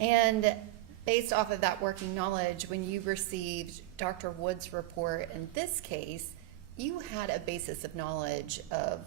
And based off of that working knowledge, when you received Dr. Wood's report in this case, you had a basis of knowledge of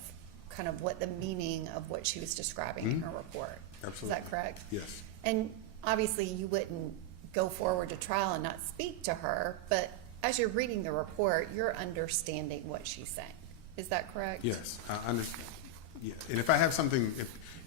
kind of what the meaning of what she was describing in her report. Absolutely. Is that correct? Yes. And obviously you wouldn't go forward to trial and not speak to her, but as you're reading the report, you're understanding what she's saying. Is that correct? Yes, I understand. Yeah, and if I have something,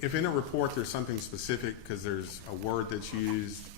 if in a report there's something specific because there's a word that's used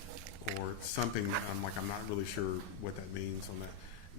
or something, I'm not really sure what that means on that,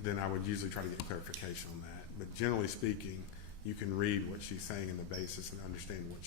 then I would usually try to get clarification on that. But generally speaking, you can read what she's saying in the basis and understand where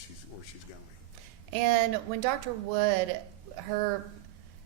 she's going. And when Dr. Wood,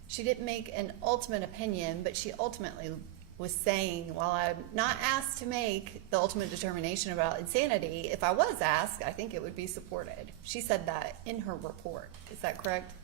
she didn't make an ultimate opinion, but she ultimately was saying, while I'm not asked to make the ultimate determination about insanity, if I was asked, I think it would be supported. She said that in her report. Is that correct?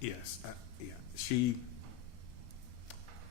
Yes, yeah.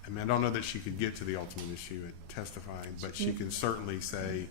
I don't know that she could get to the ultimate issue at testifying, but she can certainly say,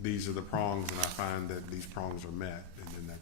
these are the prongs, and I find that these prongs are met, and then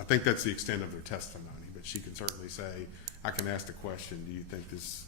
I think that's the extent of their testimony, but she can certainly say, I can ask the question, do you think this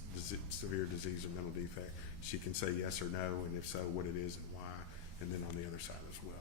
severe disease or mental defect? She can say yes or no, and if so, what it is and why, and then on the other side as well.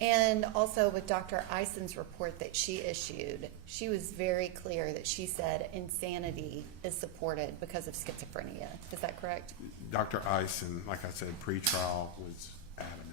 And also with Dr. Ison's report that she issued, she was very clear that she said insanity is supported because of schizophrenia. Is that correct? Dr. Ison, like I said, pre-trial was adamant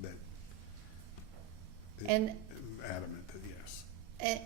that yes.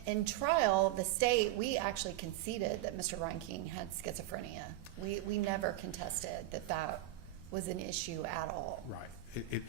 In trial, the state, we actually conceded that Mr. Reinking had schizophrenia. We never contested that was an issue at all. Right.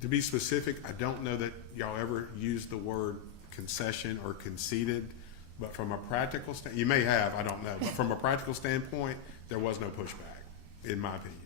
To be specific, I don't know that y'all ever used the word concession or conceded, but from a practical standpoint, you may have, I don't know, but from a practical standpoint, there was no pushback, in my opinion.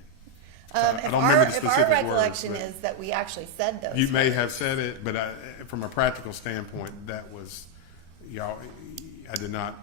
So I don't remember the specific if our words, recollection but is that we actually said those you may words. have said it, but from a practical standpoint, that was, y'all, I did not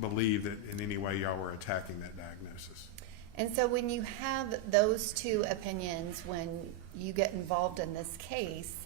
believe that in any way y'all were attacking that diagnosis. And so when you have those two opinions, when you get involved in this case,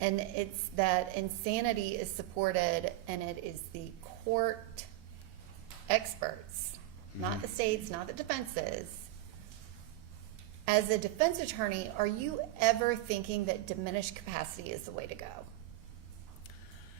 and it's that insanity is supported and it is the court experts, not the states, not the defenses. As a defense attorney, are you ever thinking that diminished capacity is the way to go?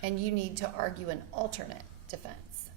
And you need to argue an alternate defense.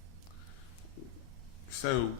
So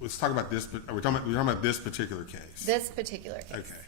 let's talk about this, but we're talking about this particular case. This particular case. Okay.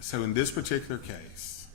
So in this particular case,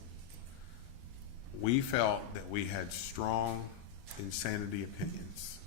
we felt that we had strong insanity opinions.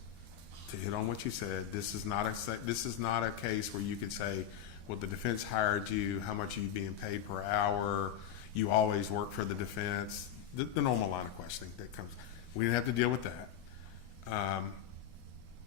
To hit on what you said, this is not a case where you could say, well, the defense hired you, how much are you being paid per hour, you always work for the defense, the normal line of questioning that comes. We didn't have to deal with that.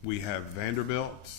We have Vanderbilt,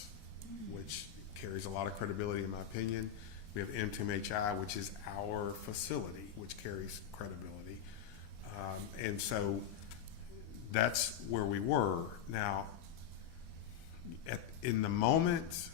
which carries a lot of credibility in my opinion. We have M2MHI, which is our facility, which carries credibility. And so that's where we were. Now, in the moment,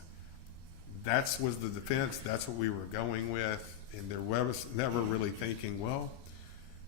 that was the defense, that's what we were going with, and there was never really thinking, well,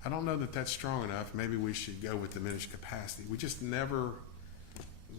I don't know that that's strong enough, maybe we should go with diminished capacity. We just never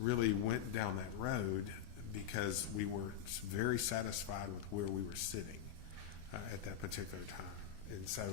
really went down that road because we were very satisfied with where we were sitting at that particular time. And so,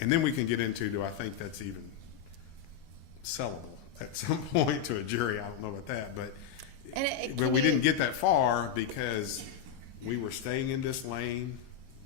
and then we can get into, do I think that's even sellable at some point to a jury? I don't know about that, but we didn't get that far because we were staying in this lane.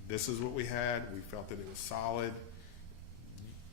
This is what we had. We felt that it was solid.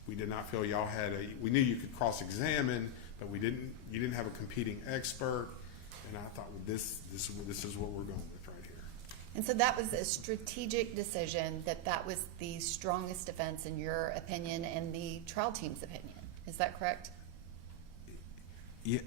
We did not feel y'all had we knew you could cross-examine, but you didn't have a competing expert. And I thought, well, this is what we're going with right here. And so that was a strategic decision that was the strongest defense in your opinion and the trial team's opinion. Is that correct? Yeah.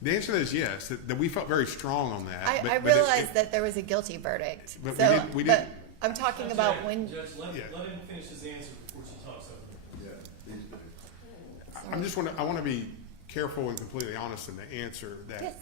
The answer to that is yes, that we felt very strong on that. I realized that there was a guilty verdict. But So, we didn't. I'm talking about when. Judge, let Yeah. him finish his answer before she talks over him. Yeah, these days. I want to be careful and completely honest in the answer that Yes.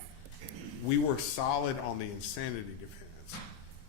we were solid on the insanity defense,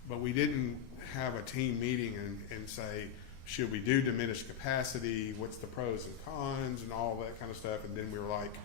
but we didn't have a team meeting and say, should we do diminished capacity? What's the pros and cons and all that kind of stuff? And then we were like,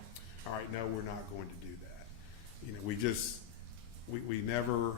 all right, no, we're not going to do that. We never,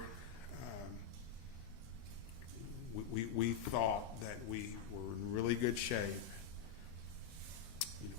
we thought that we were in really good shape.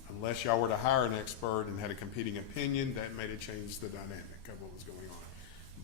Unless y'all were to hire an expert and had a competing opinion, that made it change the dynamic of what was going on.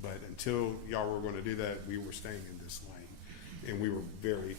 But until y'all were going to do that, we were staying in this lane, and we were very,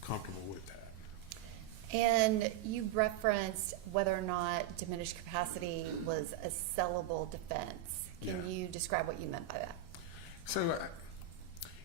comfortable with that. And you referenced whether or not diminished capacity was a sellable defense. Can Yeah. you describe what you meant by that? So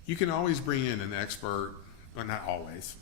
you can always bring in an expert, but not always.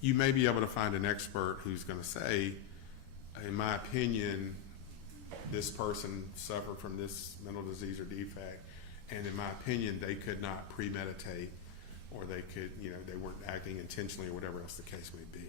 You may be able to find an expert who's going to say, in my opinion, this person suffered from this mental disease or defect, and in my opinion, they could not premeditate, or they could, they weren't acting intentionally, or whatever else the case may be.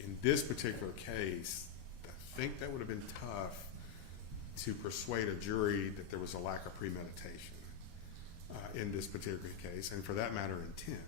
In this particular case, I think that would have been tough to persuade a jury that there was a lack of premeditation in this particular case, and for that matter, intent.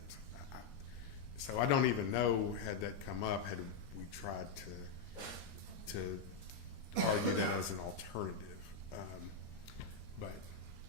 So I don't even know, had that come up, had we tried to argue that as an alternative. But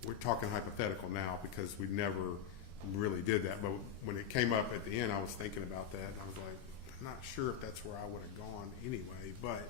we're talking hypothetical now because we never really did that. But when it came up at the end, I was thinking about that, and I was like, I'm not sure if that's where I would have gone anyway, but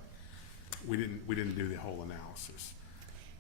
we didn't do the whole analysis.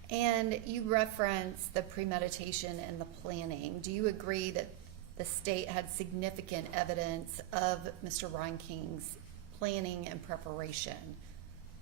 And you referenced the premeditation and the planning. Do you agree that the state had significant evidence of Mr. Reinking's planning and preparation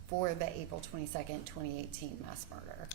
for the April 22nd, 2018 mass murder?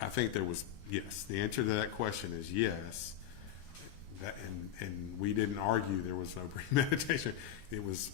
I think there was, yes. The answer to that question is yes. And we didn't argue there was no premeditation. It was,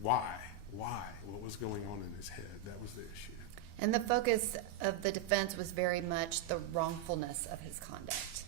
why? What was going on in his head? That was the issue. And the focus of the defense was very much the wrongfulness of his conduct.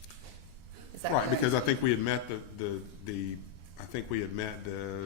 Is that Right, correct? because I think we had met the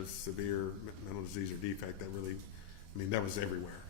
severe mental disease or defect that really, that was everywhere.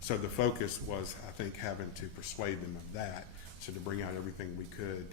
So the focus was, I think, having to persuade them of that, so to bring out everything we could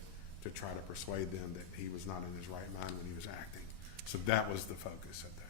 to try to persuade them that he was not in his right mind when he was acting. So that was the focus of that.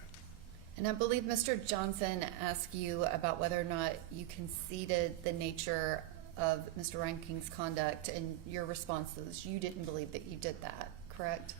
And I believe Mr. Johnson asked you about whether or not you conceded the nature of Mr. Reinking's conduct, and your response was you didn't believe that you did that, correct?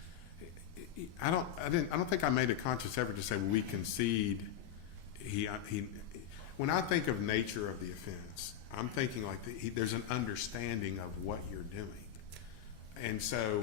I don't think I made a conscious effort to say we concede. When I think of nature of the offense, I'm thinking like there's an understanding of what you're doing, and so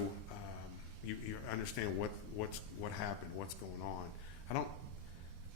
you understand what happened, what's going on.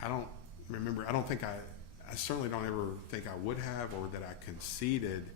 I don't remember. I certainly don't ever think I would have, or that I conceded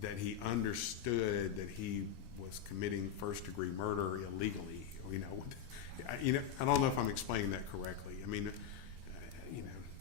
that he understood that he was committing first-degree murder illegally. I don't know if I'm explaining that correctly.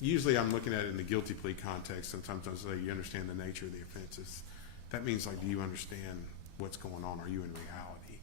Usually I'm looking at it in the guilty plea context. Sometimes I say you understand the nature of the offenses. That means, like, do you understand what's going on? Are you in reality?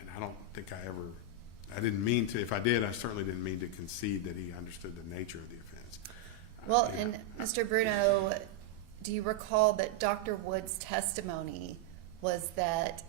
And I don't think I didn't mean to. If I did, I certainly didn't mean to concede that he understood the nature of the offense. Well, and Mr. Bruno, do you recall that Dr. Wood's testimony was that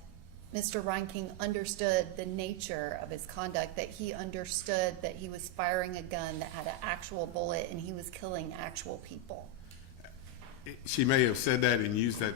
Mr. Reinking understood the nature of his conduct, that he understood that he was firing a gun that had an actual bullet and he was killing actual people? She may have said that and used that,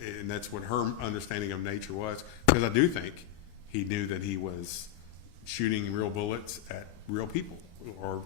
and that's what her understanding of nature was, because I do think he knew that he was shooting real bullets at real people. Or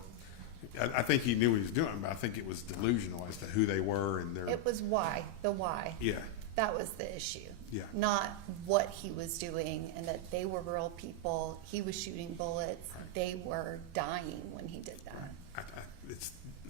I think he knew what he was doing, but I think it was delusional as to who they were and their... It was why, the why. Yeah. That was the issue. Yeah. Not what he was doing, and that they were real people. He was shooting bullets. Right. They were dying when he did that.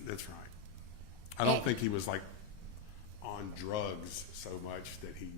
That's right. I don't think he was like on drugs so much that he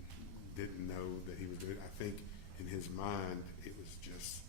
didn't know that he was doing it. I think in his mind it was just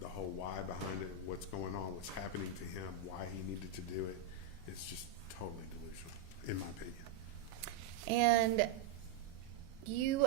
the whole why behind it, what's going on, what's happening to him, why he needed to do it. It's just totally delusional, in my opinion. And you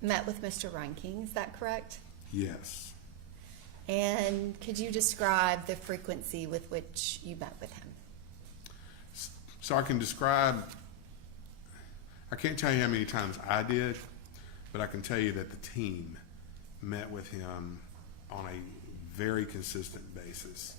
met with Mr. Reinking, is that correct? Yes. And could you describe the frequency with which you met with him? So I can describe, I can't tell you how many times I did, but I can tell you that the team met with him on a very consistent basis.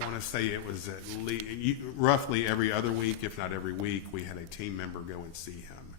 I want to say it was at least roughly every other week, if not every week, we had a team member go and see him.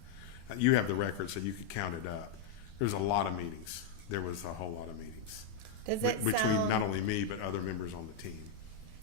You have the record, so you could count it up. There was a lot of meetings. There was a whole lot of meetings. Does it Between sound, not only me, but other members on the team.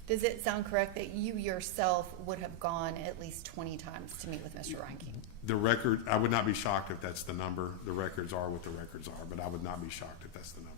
does it sound correct that you yourself would have gone at least 20 times to meet with Mr. Reinking? The record, I would not be shocked if that's the number. The records are what the records are, but I would not be shocked if that's the number.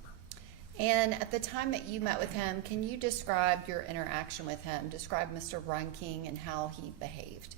And at the time that you met with him, can you describe your interaction with him? Describe Mr. Reinking and how he behaved.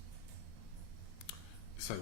So,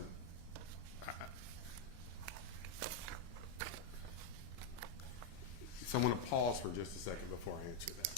so I want to pause for just a second before I answer that.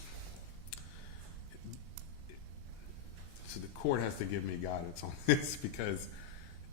So the court has to give me guidance on this because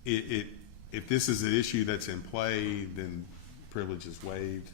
if this is an issue that's in play, then privilege is waived,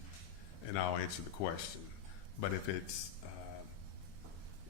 and I'll answer the question. But if it's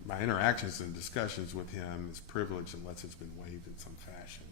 my interactions and discussions with him is privileged unless it's been waived in some fashion.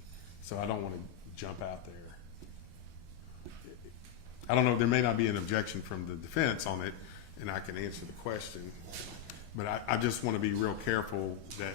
So I don't want to jump out there. I don't know, there may not be an objection from the defense on it, and I can answer the question. But I just want to be real careful that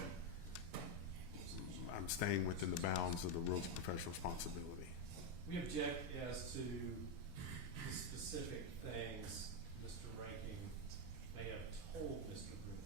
I'm staying within the bounds of the rules of professional responsibility. We object as to the specific things Mr. Reinking may have told Mr. Bruno,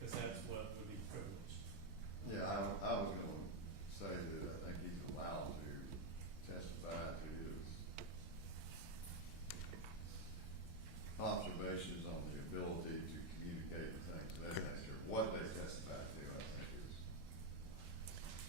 because that's what would be privileged. Yeah, I was gonna say that I think he's allowed to testify to his observations on the ability to communicate and things of that nature. What they testified to, I think is.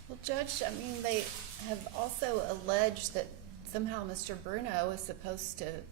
Well, Judge, I mean, they have also alleged that somehow Mr. Bruno is supposed to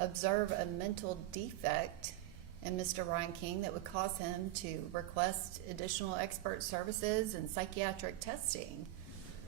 observe a mental defect in Mr. Reinking that would cause him to request additional expert services and psychiatric testing.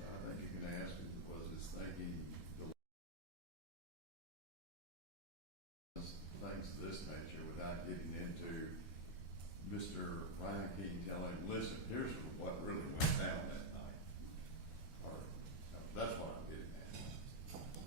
I think you can ask him, was his thinking, things of this nature without getting into Mr. Reinking telling him, listen, here's what really went down that night. Or, that's what I'm getting at.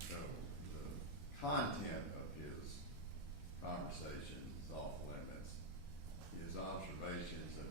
So the content of his conversations is off limits. His observations of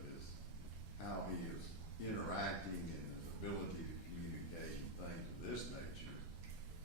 how he is interacting and his ability to communicate and things of this nature,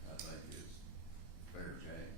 I think is fair game.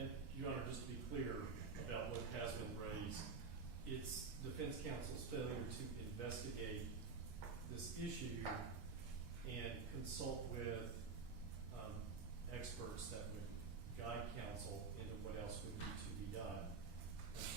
And, Your Honor, just to be clear about what has been raised, it's defense counsel's failure to investigate this issue and consult with experts that would guide counsel into what else would need to be done.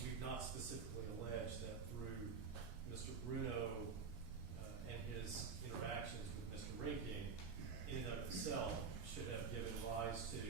We've not specifically alleged that through Mr. Bruno and his interactions with Mr. Reinking, in and of itself, should have given rise to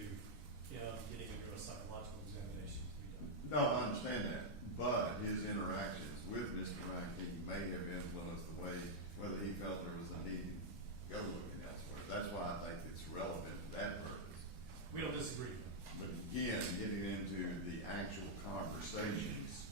him getting into a psychological examination to be done. No, I understand that, but his interactions with Mr. Reinking may have influenced the way, whether he felt there was a need to go looking elsewhere. That's why I think it's relevant to that purpose. We don't disagree. But again, getting into the actual conversations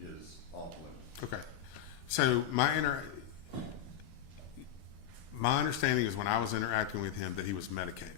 is off limits. Okay. So my understanding is when I was interacting with him that he was medicated.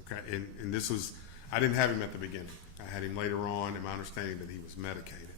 Okay. And this was, I didn't have him at the beginning. I had him later on, and my understanding that he was medicated.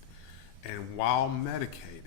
And while medicated,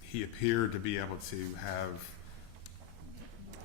he appeared to be able to have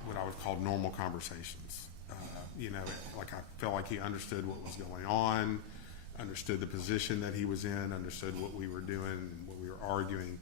what I would call normal conversations. You know, like I felt like he understood what was going on, understood the position that he was in, understood what we were doing and what we were arguing.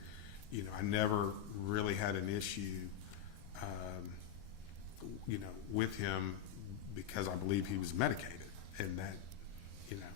You know, I never really had an issue, you know, with him because I believe he was medicated, and that, you know,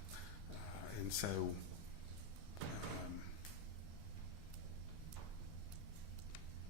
and so,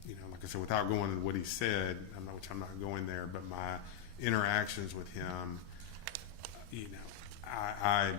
you know, like I said, without going into what he said, I'm not going there, but my interactions with him, you know, I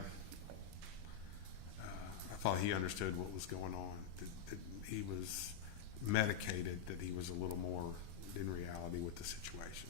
thought he understood what was going on, that he was medicated, that he was a little more in reality with the situation.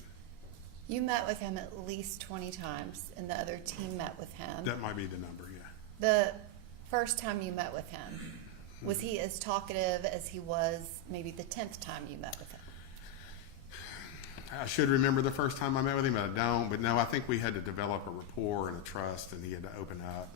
You met with him at least 20 times, and the other team met with him. That might be the number, yeah. The first time you met with him, was he as talkative as he was maybe the 10th time you met with him? I should remember the first time I met with him, but I don't. But no, I think we had to develop a rapport and a trust, and he had to open up.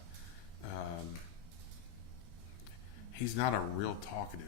He's not a real talkative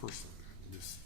person. Just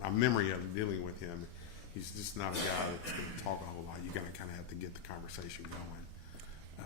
my memory of dealing with him, he's just not a guy that's going to talk a whole lot. You got to kind of have to get the conversation going.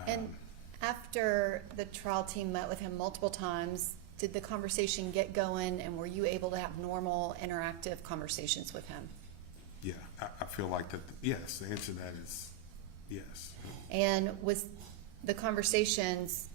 And after the trial team met with him multiple times, did the conversation get going, and were you able to have normal, interactive conversations with him? Yeah, I feel like that. Yes, the answer to that is yes. And was the conversations,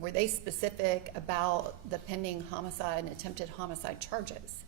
were they specific about the pending homicide and attempted homicide charges?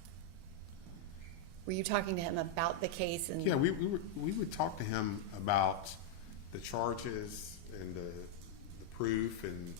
Were you talking to him about the case and? Yeah, we would talk to him about the charges and the proof, and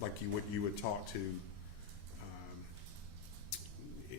like you would talk to,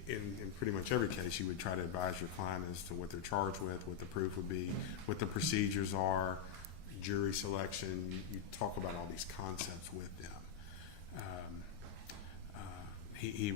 in pretty much every case, you would try to advise your client as to what they're charged with, what the proof would be, what the procedures are, jury selection. You talk about all these concepts with them. He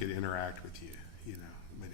could interact with you, you know, but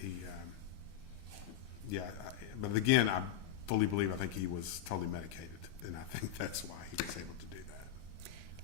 but again, I fully believe, I think he was totally medicated, and I think that's why he was able to do that.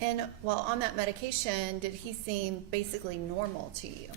And while on that medication, did he seem basically normal to you?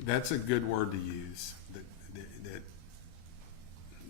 That's a good word to use.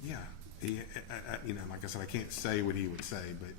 Yeah, you know, like I said, I can't say what he would say, but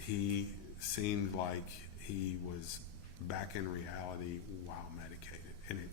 he seemed like he was back in reality while medicated, and it,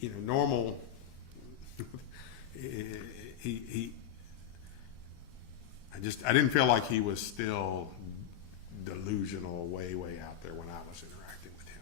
you know, normal. I didn't feel like he was still delusional way out there when I was interacting with him.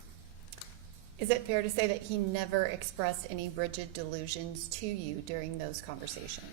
Is it fair to say that he never expressed any rigid delusions to you during those conversations?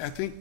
I think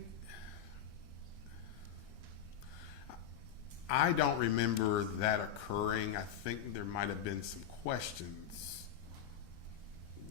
I don't remember that occurring. I think there might have been some questions,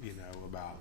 you know, about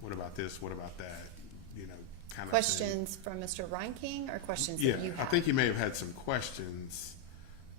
what about this, what about that, you know, kind of Questions from Mr. Reinking or questions thing. that you Yeah, had? I think he may have had some questions.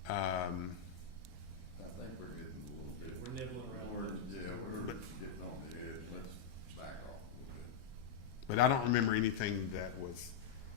I think we're getting a little bit. We're nibbling around. We're getting on the edge. Let's back off a little bit. But I don't remember anything that was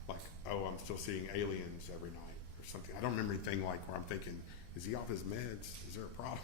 like, oh, I'm still seeing aliens every night or something. I don't remember anything like where I'm thinking, is he off his meds? Is there a problem?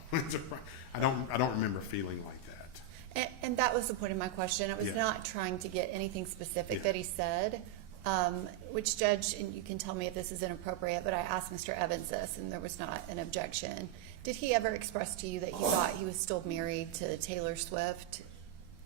I don't remember feeling like that. And that was the point of my question. I was Yeah. not trying to get anything specific Yeah. that he said. Which judge, and you can tell me if this is inappropriate, but I asked Mr. Evans this, and there was not an objection. Did he ever express to you that he thought he was still married to Taylor Swift?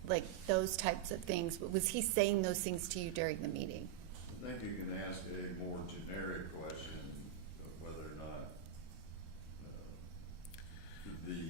Like those types of things? Was he saying those things to you during the meeting? I think you can ask a more generic question of whether or not the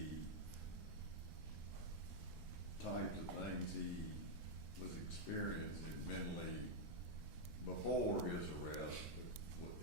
types of things he was experiencing mentally before his arrest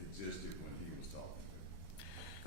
existed when he was talking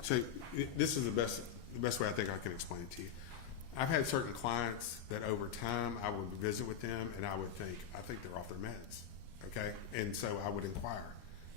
to him. So this is the best way I think I can explain it to you. I've had certain clients that over time I would visit with them and I would think, I think they're off their meds, okay? And so I would inquire,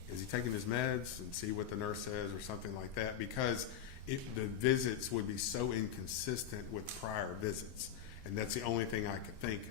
is he taking his meds, and see what the nurse says or something like that, because the visits would be so inconsistent with prior visits, and that's the only thing I could think of.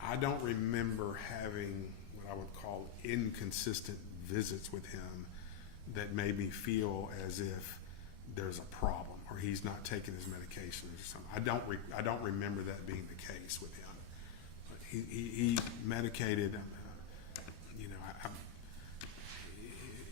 I don't remember having what I would call inconsistent visits with him that made me feel as if there's a problem or he's not taking his medications or something. I don't remember that being the case with him. But he medicated. You know,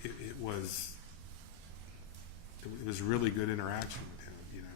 it was really good interaction with him. You know.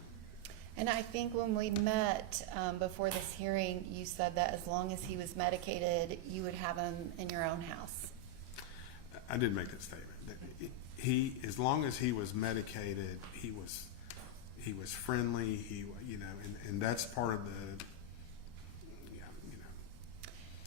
And I think when we met before this hearing, you said that as long as he was medicated, you would have him in your own house. I did make that statement. That as long as he was medicated, he was friendly. You know, and that's part of the. You know.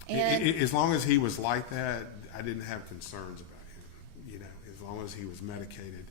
And As long as he was like that, I didn't have concerns about him. You know, as long as he was medicated,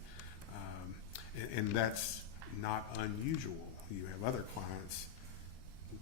and that's not unusual. You have other clients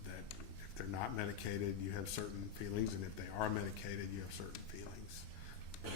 that if they're not medicated, you have certain feelings, and if they are medicated, you have certain feelings. But,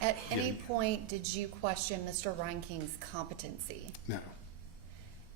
at any yeah. point, did you question Mr. Reinking's competency? no,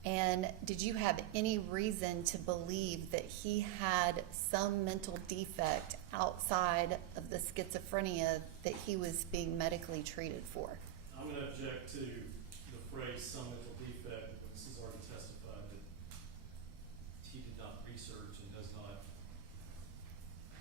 And did you have any reason to believe that he had some mental defect outside of the schizophrenia that he was being medically treated for? I'm going to object to the phrase "some mental defect." This has already testified that he did not research and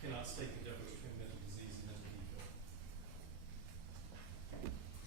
cannot state the difference between mental disease and mental defect.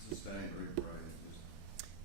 Sustained rephrase.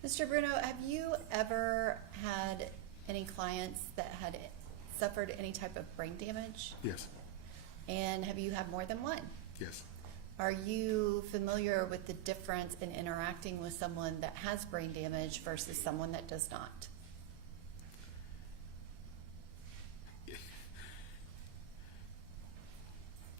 Mr. Bruno, have you ever had any clients that had suffered any type of brain damage? yes, And have you had more than one? yes, Are you familiar with the difference in interacting with someone that has brain damage versus someone that does not?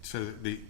So the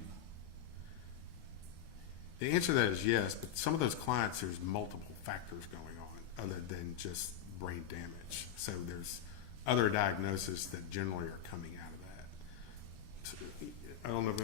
answer to that is yes, but some of those clients, there's multiple factors going on other than just brain damage. So there's other diagnoses that generally are coming out of that. So, I don't know if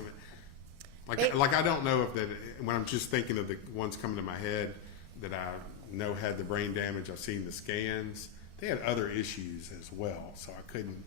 like I don't know if that when I'm just thinking of the ones coming to my head that I know had the brain damage. I've seen the scans. They had other issues as well, so I couldn't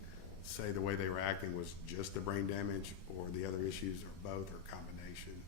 say the way they were acting was just the brain damage or the other issues or both or combination.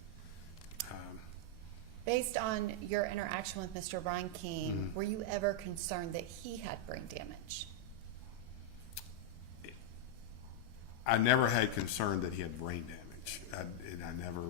Based on your interaction with Mr. Reinking, were you ever concerned that he had brain damage? I never had concern that he had brain damage. I never,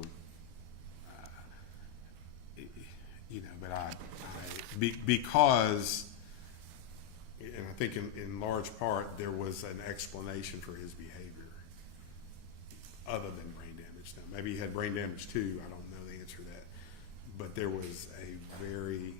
but because, and I think in large part, there was an explanation for his behavior other than brain damage. Now, maybe he had brain damage too. I don't know the answer to that. But there was a very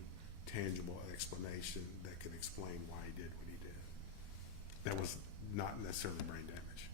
tangible explanation that could explain why he did what he did. That was not necessarily brain damage.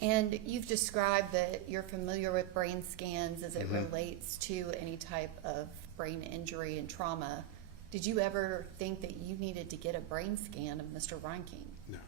And you've described that you're familiar with brain scans as it relates to any type of brain injury and trauma. Did you ever think that you needed to get a brain scan of Mr. Reinking? No.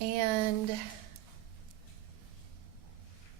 And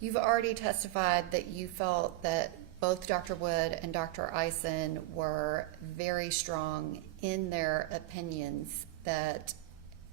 you've already testified that you felt that both Dr. Wood and Dr. Eisen were very strong in their opinions that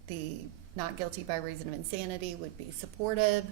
the not guilty by reason of insanity would be supportive,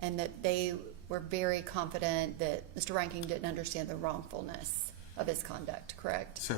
and that they were very confident that Mr. Reinking didn't understand the wrongfulness of his conduct, correct? So,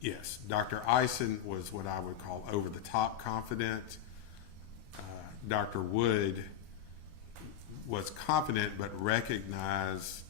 yes, Dr. Eisen was what I would call over-the-top confident. Dr. Wood was confident but recognized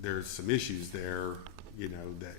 there's some issues there, that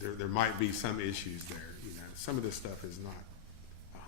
there might be some issues there. Some of this stuff is not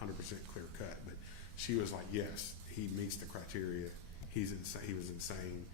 100% clear cut, but she was like, yes, he meets the criteria. He's insane. He was insane.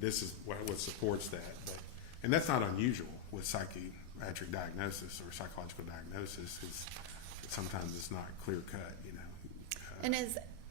This is what supports that. And that's not unusual with psychiatric diagnosis or psychological diagnosis. Sometimes it's not clear cut, And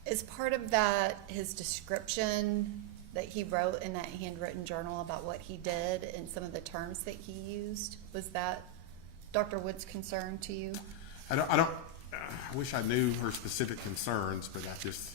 is part of that his description that he wrote in that handwritten journal about what he did and some of the terms that he used? Was that Dr. Wood's concern to you? I wish I knew her specific concerns, but I just,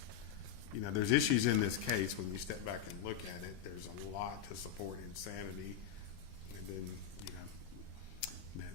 there's issues in this case when you step back and look at it. There's a lot to support insanity, and then,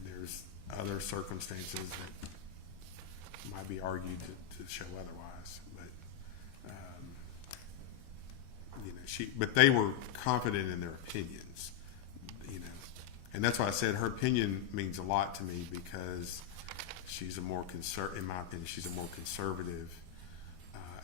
there's other circumstances that might be argued to show otherwise. But, but they were confident in their opinions, and that's why I said her opinion means a lot to me, because she's in my opinion, she's a more conservative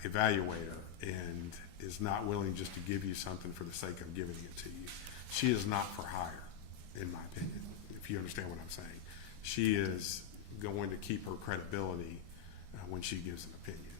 evaluator and is not willing just to give you something for the sake of giving it to you. She is not for hire, in my opinion, if you understand what I'm saying. She is going to keep her credibility when she gives an opinion.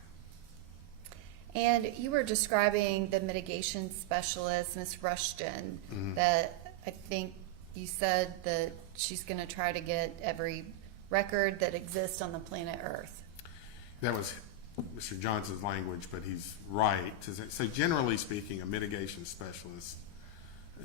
And you were describing the mitigation specialist, Ms. Rushton, that I think you said that she's going to try to get every record that exists on the planet Earth. That was Mr. Johnson's language, but he's right. So generally speaking, a mitigation specialist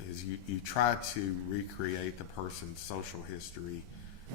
is you try to recreate the person's social history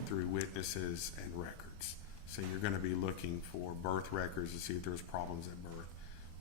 through witnesses and records. So you're going to be looking for birth records to see if there's problems at birth,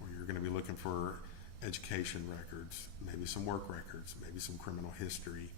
or you're going to be looking for education records, maybe some work records, maybe some criminal history,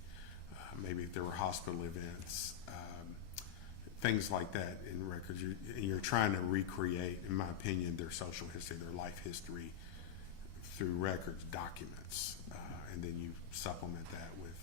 maybe if there were hospital events, things like that in records. You're trying to recreate, in my opinion, their social history, their life history through records, documents, and then you supplement that with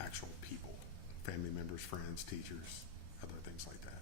actual people, family members, friends, teachers, other things like that.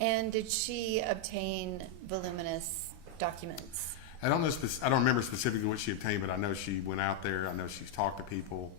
And did she obtain voluminous documents? I don't remember specifically what she obtained, but I know she went out there. I know she's talked to people,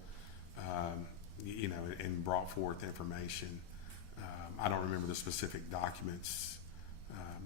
and brought forth information. I don't remember the specific documents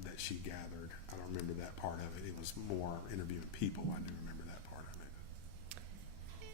that she gathered. I don't remember that part of it. It was more interviewing people. I do remember that part of it.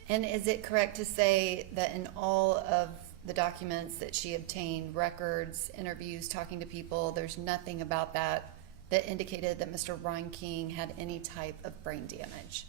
And is it correct to say that in all of the documents that she obtained, records, interviews, talking to people, there's nothing about that that indicated that Mr. Reinking had any type of brain damage?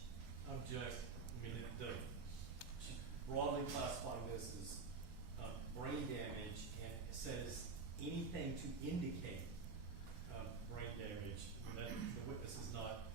Object, I mean, broadly classifying this as brain damage, and it says anything to indicate brain damage, that the witness is not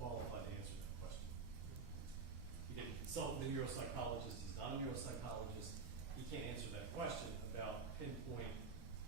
qualified to answer that question. He didn't consult with a neuropsychologist, he's not a neuropsychologist, he can't answer that question about pinpoint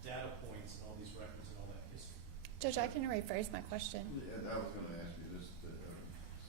data points and all these records and all that history. Judge, I can rephrase my question. Yeah, I was gonna ask you this,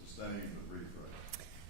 sustain the rephrase.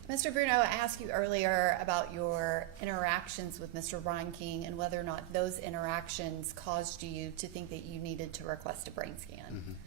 Mr. Bruno, I asked you earlier about your interactions with Mr. Reinking and whether or not those interactions caused you to think that you needed to request a brain scan.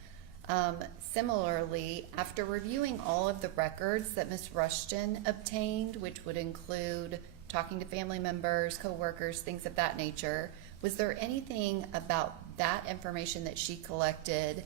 Similarly, after reviewing all of the records that Ms. Rushton obtained, which would include talking to family members, coworkers, things of that nature, was there anything about that information that she collected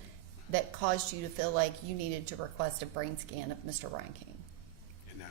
that caused you to feel like you needed to request a brain scan of Mr. Reinking? And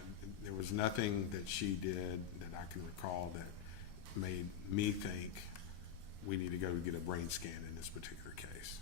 there was nothing that she did that I can recall that made me think we need to go get a brain scan in this particular case.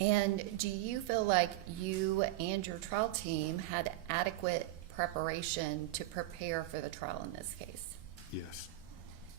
And do you feel like you and your trial team had adequate preparation to prepare for the trial in this case? Yes.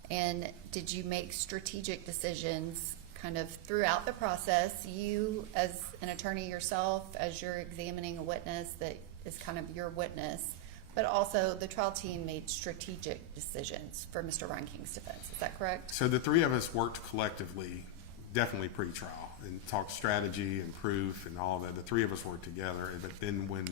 And did you make strategic decisions kind of throughout the process, you as an attorney yourself, as you're examining a witness that is kind of your witness, but also the trial team made strategic decisions for Mr. Reinking's defense, is that correct? So the three of us worked collectively, definitely pre-trial, and talked strategy and proof and all that. The three of us worked together, but then when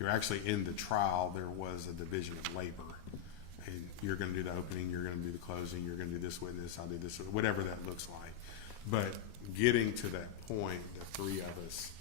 you're actually in the trial, there was a division of labor. And you're gonna do the opening, you're gonna do the closing, you're gonna do this witness, I'll do this, whatever that looks like. But getting to that point, the three of us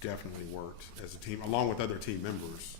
definitely worked as a team, along with other team members,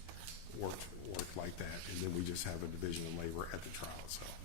worked like that. And then we just have a division of labor at the trial itself.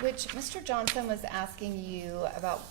Which Mr. Johnson was asking you about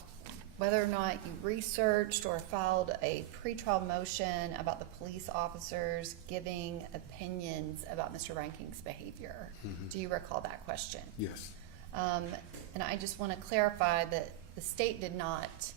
whether or not you researched or filed a pretrial motion about the police officers giving opinions about Mr. Reinking's behavior. Do you recall that question? Yes. And I just want to clarify that the state did not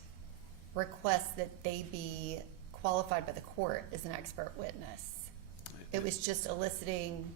request that they be qualified by the court as an expert witness. It was just eliciting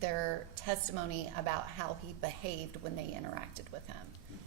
their testimony about how he behaved when they interacted with him.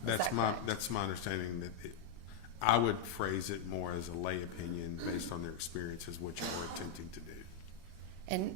Is that correct? That's my understanding, that I would phrase it more as a lay opinion based on their experiences, which we're attempting to do. And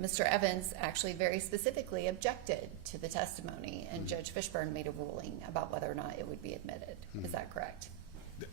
Mr. Evans actually very specifically objected to the testimony, and Judge Fishburne made a ruling about whether or not it would be admitted. Is that correct?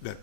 That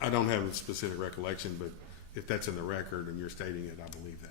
I don't have a specific recollection, but if that's in the record and you're stating it, I believe that.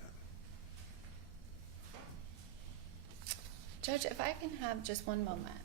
Judge, if I can have just one moment.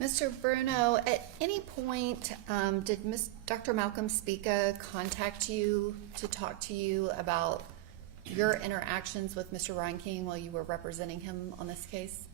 Mr. Bruno, at any point, did Dr. Malcolm Spica contact you to talk to you about your interactions with Mr. Reinking while you were representing him on this case?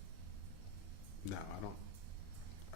No, I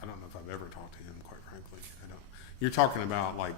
don't know if I've ever talked to him, quite frankly. I don't. You're talking about like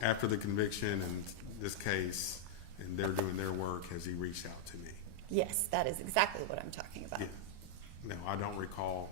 after the conviction and this case, and they're doing their work, has he reached out to me? Yes, that is exactly what I'm talking about. Yeah. No, I don't recall.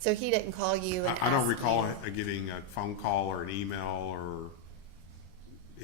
So he didn't call you and I don't ask recall you- getting a phone call or an email or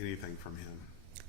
anything from him.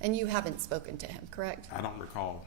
And you haven't spoken to him, correct? I don't recall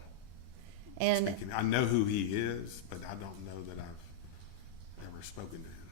And speaking. I know who he is, but I don't know that I've ever spoken to him.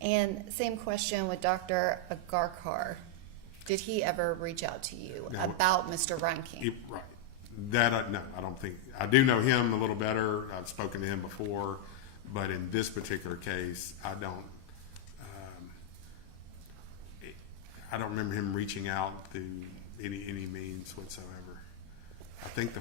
And same question with Dr. Agarkar. Did he ever reach out to you No. about Mr. Reinking? Right. That, no, I don't think. I do know him a little better. I've spoken to him before. But in this particular case, I don't remember him reaching out through any means whatsoever. I think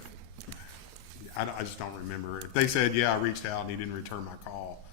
I just don't remember. If they said, yeah, I reached out and he didn't return my call.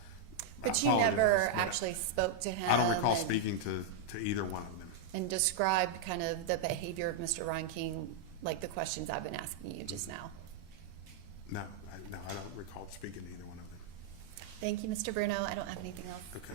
But I you never apologize, but actually spoke to him? I don't recall and- speaking to either one of them. And described kind of the behavior of Mr. Reinking, like the questions I've been asking you just now? No, no, I don't recall speaking to either one of them. Thank you, Mr. Bruno. I don't have anything else. Okay.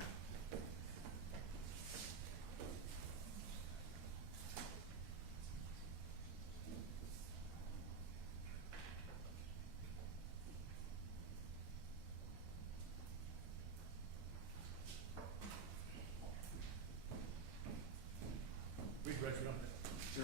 Read Richard on that. Sure.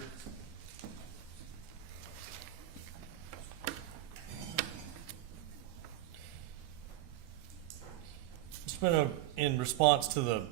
Mr. Bruno, in response to the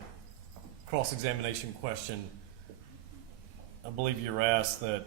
cross-examination question, I believe you were asked that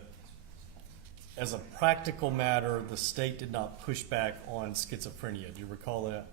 as a practical matter, the state did not push back on schizophrenia. Do you recall that?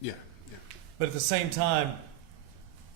Yeah, yeah. But at the same time,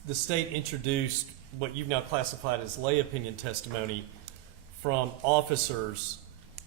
the state introduced what you've now classified as lay opinion testimony from officers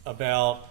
about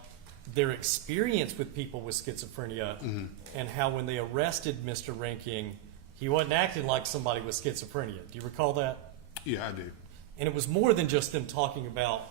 their experience with people with schizophrenia and how when they arrested Mr. Reinking, he wasn't acting like somebody with schizophrenia. Do you recall that? Yeah, I do. And it was more than just them talking about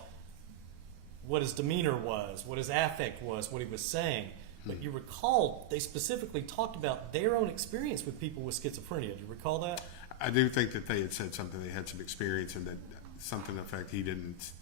what his demeanor was, what his affect was, what he was saying. But you recall they specifically talked about their own experience with people with schizophrenia. Do you recall that? I do think that they had said something, they had some experience, and that something to the effect he didn't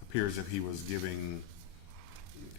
appear as if he was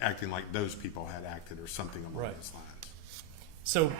acting like those people had acted or something along Right. those lines. So,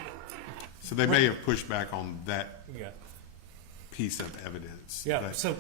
So they may have pushed back on that yeah. piece of evidence. Yeah, But so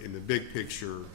in the big picture,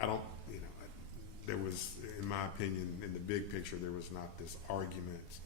I don't, there was, in my opinion, in the big picture, there was not this argument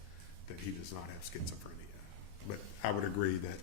that he does not have schizophrenia. But I would agree that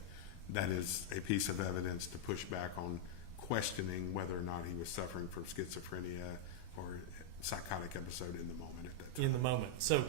that is a piece of evidence to push back on questioning whether or not he was suffering from schizophrenia or psychotic episode in the moment at that time. in the moment. So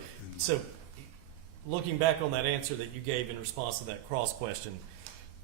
looking back on that answer that you gave in response to that cross question,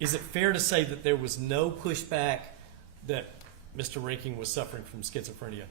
is it fair to say that there was no pushback that Mr. Reinking was suffering from schizophrenia?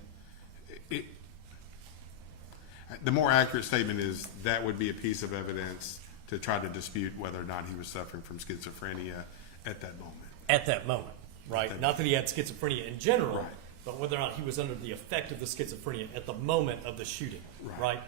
The more accurate statement is that would be a piece of evidence to try to dispute whether or not he was suffering from schizophrenia at that moment. At that moment, right? Not that he had schizophrenia in general, Right. but whether or not he was under the effect of the schizophrenia at the moment of the shooting, Right. right?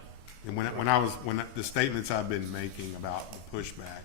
And when the statements I've been making about the pushback,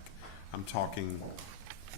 I'm talking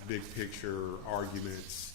big picture arguments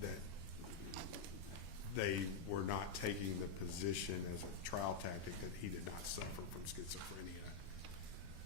that they were not taking the position as a trial tactic that he did not suffer from schizophrenia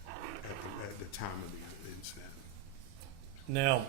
at the time of the incident. Now,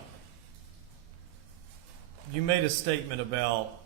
you made a statement about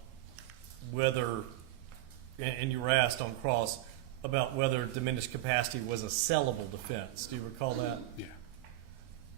whether, and you were asked on cross, about whether diminished capacity was a sellable defense. Do you recall that? Yeah.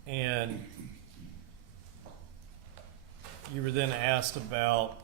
And you were then asked about,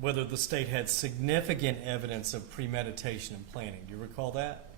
whether the state had significant evidence of premeditation and planning. Do you recall that?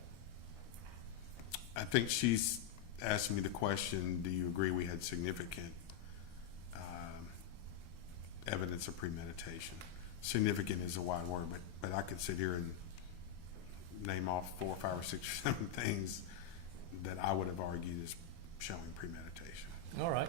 I think she's asked me the question, do you agree we had significant evidence of premeditation? Significant is a wide word, but I could sit here and name off 4, 5, or 6 or 7 things that I would have argued as showing premeditation. All right.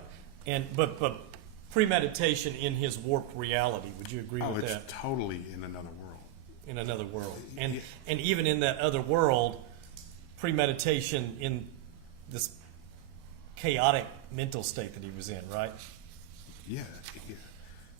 But premeditation in his warped reality, would you agree with it's that? totally in another world. In another world. And even in that other world, premeditation in this chaotic mental state that he was in, right? Yeah.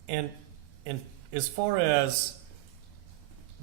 And as far as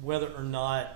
whether or not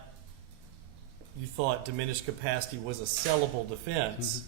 you thought diminished capacity was a sellable defense,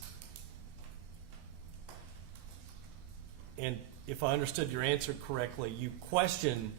and if I understood your answer correctly, you question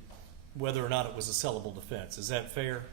whether or not it was a sellable defense. Is that fair,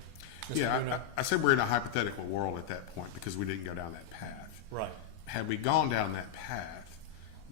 Mr. Bruno? I said we're in a hypothetical world at that point because we didn't go down that path. Right. Had we gone down that path,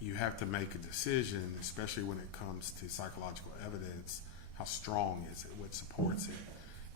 you have to make a decision, especially when it comes to psychological evidence, how strong is it, what supports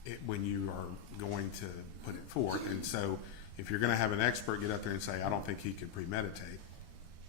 it when you are going to put it forth. And so if you're going to have an expert get up there and say, I don't think he could premeditate,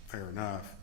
fair enough.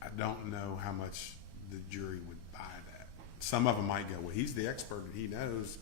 I don't know how much the jury would buy that. Some of them might go, well, he's the expert and he knows,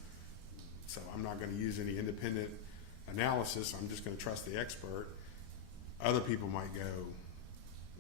so I'm not going to use any independent analysis. I'm just going to trust the expert. Other people might go,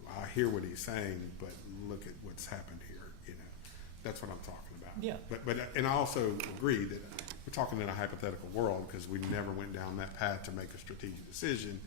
I hear what he's saying, but look at what's happened here. That's what I'm talking about. Yeah. But and I also agree that we're talking in a hypothetical world because we never went down that path to make a strategic decision.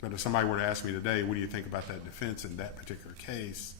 But if somebody were to ask me today, what do you think about that defense in that particular case?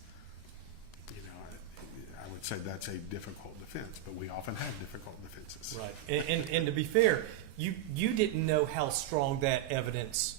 You know, I would say that's a difficult defense, but we often have difficult defenses. Right. And to be fair, you didn't know how strong that evidence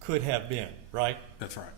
could have been, right? That's right.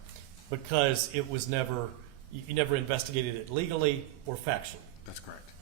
Because it was never, you never investigated it legally or factually. That's correct.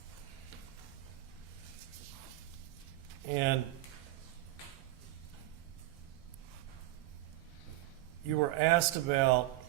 And you were asked about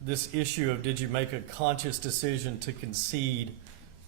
this issue of did you make a conscious decision to concede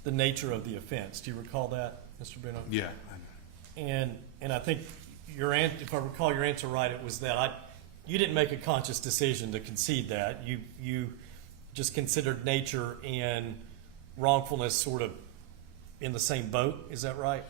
the nature of the offense? Do you recall that, Mr. Bruno? Yeah. And I think if I recall your answer right, it was that you didn't make a conscious decision to concede that. You just considered nature and wrongfulness sort of in the same boat. Is that right?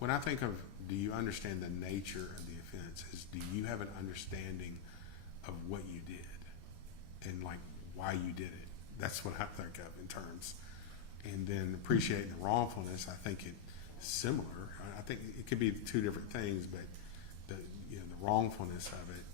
When I think of do you understand the nature of the offense, is do you have an understanding of what you did and like why you did it? That's what I think of in terms. And then appreciating the wrongfulness, I think it's similar. I think it could be two different things, but the wrongfulness of it,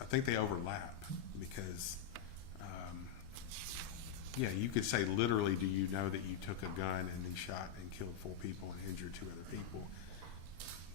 I think they overlap because, you could say literally, do you know that you took a gun and then shot and killed 4 people and injured 2 other people?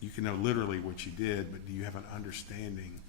You can know literally what you did, but do you have an understanding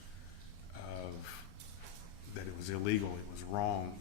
of that it was illegal, it was wrong?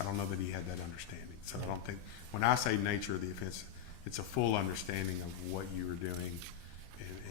I don't know that he had that understanding. So I don't think, when I say nature of the offense, it's a full understanding of what you were doing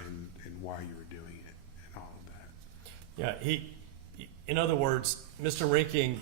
and why you were doing it and all of that. Yeah, in other words, Mr. Reinking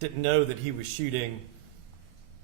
didn't know that he was shooting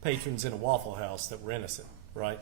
patrons in a Waffle House that were innocent, right?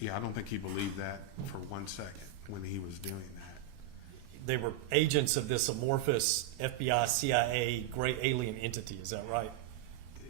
Yeah, I don't think he believed that for 1 second when he was doing that. They were agents of this amorphous FBI, CIA, gray alien entity. Is that right?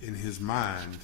In his mind,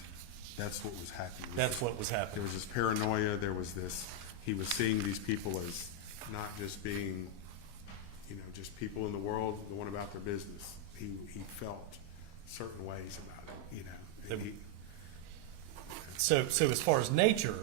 that's what was happening. That's what was There happening. was this paranoia. There was this. He was seeing these people as not just being, just people in the world going about their business. He felt certain ways about it. And So as far as nature,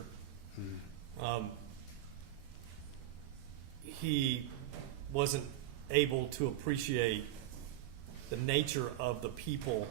he wasn't able to appreciate the nature of the people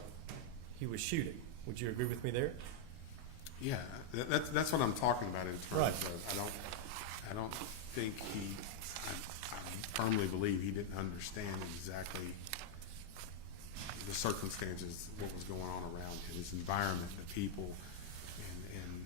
he was shooting. Would you agree with me there? Yeah, that's what I'm talking about in terms Right. of I don't think I firmly believe he didn't understand exactly the circumstances, what was going on around him, his environment, the people, and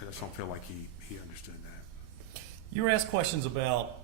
I just don't feel like he understood that. You were asked questions about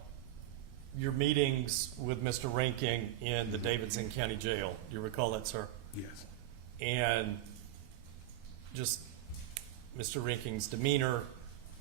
your meetings with Mr. Reinking in the Davidson County Jail. Do you recall that, sir? Yes. And just Mr. Reinking's demeanor,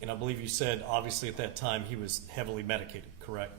and I believe you said obviously at that time he was heavily medicated, correct?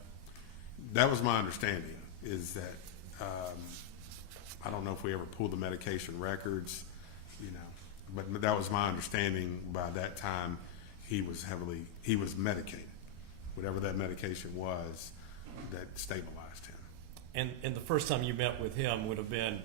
That was my understanding, is that I don't know if we ever pulled the medication records, but that was my understanding. By that time, he was medicated. Whatever that medication was, that stabilized him. And the first time you met with him would have been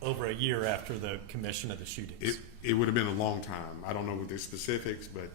over a year after the commission of the shootings. It would have been a long time. I don't know what the specifics, but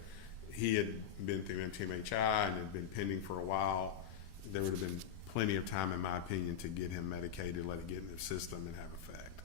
he had been through MTMHI and had been pending for a while. There would have been plenty of time, in my opinion, to get him medicated, let it get in the system and have effect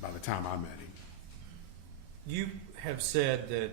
by the time I met him. You have said that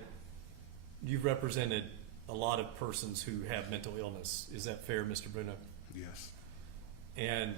you've represented a lot of persons who have mental illness. Is that fair, Mr. Bruno? Yes. And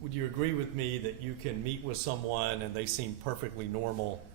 would you agree with me that you can meet with someone and they seem perfectly normal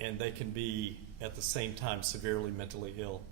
and they can be at the same time severely mentally ill?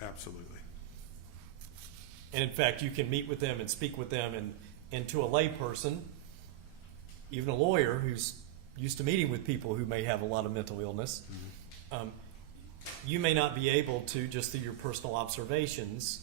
Absolutely. And in fact, you can meet with them and speak with them, and to a lay person, even a lawyer who's used to meeting with people who may have a lot of mental illness, you may not be able to, just through your personal observations,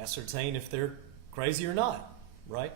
ascertain if they're crazy or not, right?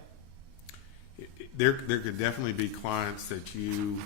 There could definitely be clients that you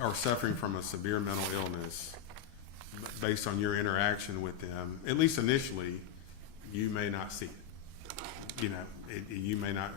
are suffering from a severe mental illness. Based on your interaction with them, at least initially, you may not see it. You may not.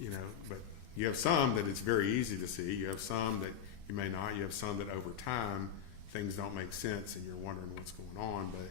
you know, but you have some that it's very easy to see. You have some that you may not. You have some that over time things don't make sense and you're wondering what's going on. But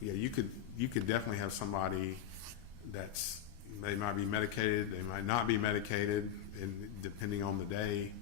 yeah, you could definitely have somebody they might be medicated, they might not be medicated, and depending on the day,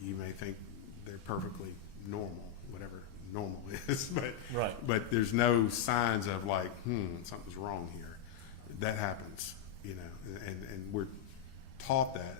you may think they're perfectly normal, whatever normal is. Right. But there's no signs of like, something's wrong here. That happens, you know, and we're taught that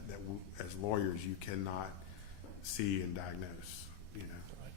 as lawyers you cannot see and diagnose, you know. Right.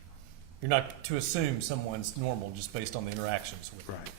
You're not to assume someone's normal just based on the interactions with them. Right.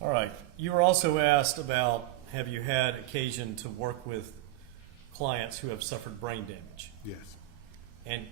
All right. You were also asked about, have you had occasion to work with clients who have suffered brain damage? Yes. And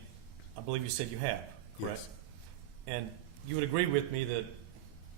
I believe you said you have, correct? Yes. And you would agree with me that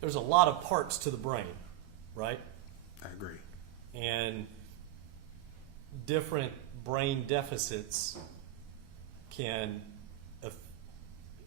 there's a lot of parts to the brain, right? I agree. And different brain deficits can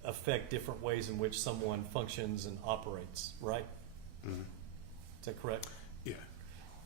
affect different ways in which someone functions and operates, right? Mm-hmm. Is that correct? Yeah.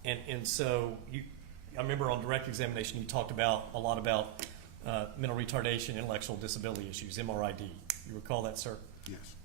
And so I remember on direct examination you talked a lot about mental retardation, intellectual disability issues, MRID. You recall that, sir? Yes.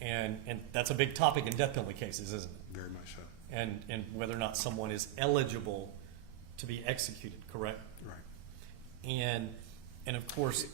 And that's a big topic in death penalty cases, isn't it? Very much so. And whether or not someone is eligible to be executed, correct? Right. And of course,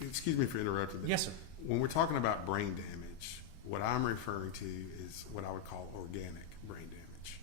Excuse me for interrupting. yes, sir. When we're talking about brain damage, what I'm referring to is what I would call organic brain damage.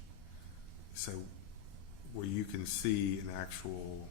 So where you can see an actual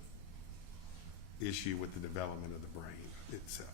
issue with the development of the brain itself.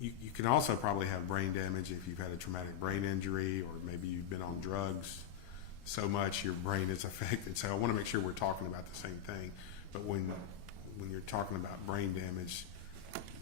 You can also probably have brain damage if you've had a traumatic brain injury, or maybe you've been on drugs so much your brain is affected. So I want to make sure we're talking about the same thing. But when you're talking about brain damage,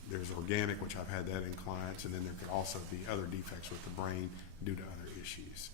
there's organic, which I've had that in clients, and then there could also be other defects with the brain due to other issues.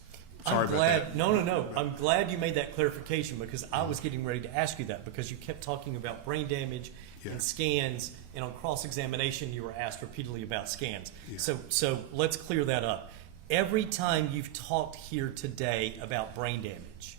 Sorry I'm glad. about that. No. I'm glad you made that clarification, because I was getting ready to ask you that, because you kept talking about brain damage Yeah. and scans, and on cross-examination you were asked repeatedly about scans. Yeah. So let's clear that up. Every time you've talked here today about brain damage,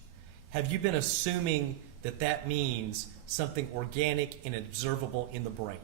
have you been assuming that means something organic and observable in the brain?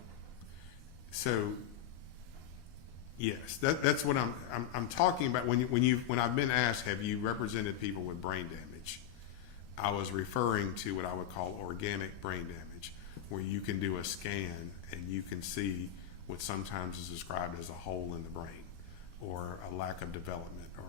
So, yes, that's what I'm talking about. When I've been asked, have you represented people with brain damage? I was referring to what I would call organic brain damage, where you can do a scan and you can see what sometimes is described as a hole in the brain, or a lack of development, or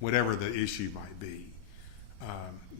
whatever the issue might be.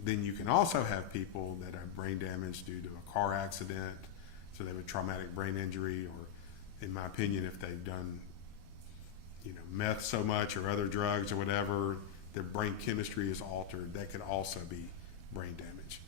Then you can also have people that have brain damage due to a car accident, so they have a traumatic brain injury, or in my opinion, if they've done, meth so much or other drugs or whatever, their brain chemistry is altered. That could also be brain damage.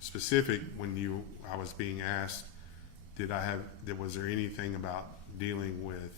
Specific, I was being asked, was there anything about dealing with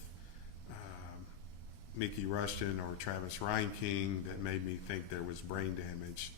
Mickey Rushton or Travis Reinking that made me think there was brain damage?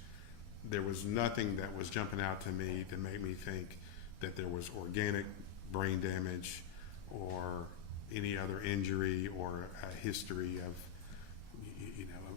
There was nothing that was jumping out to me to make me think that there was organic brain damage or any other injury or a history of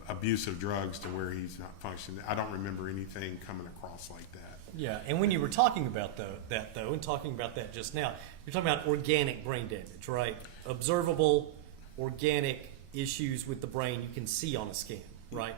abuse of drugs to where he's not functioning. I don't remember anything coming across like that. Yeah, and when you were talking about that and talking about that just now, you're talking about organic brain damage, right? Observable, organic issues with the brain you can see on a scan, right?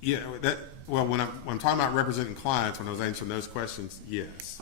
Yeah, when I'm talking about representing clients, when I was answering those questions, yes.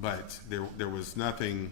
But there was nothing,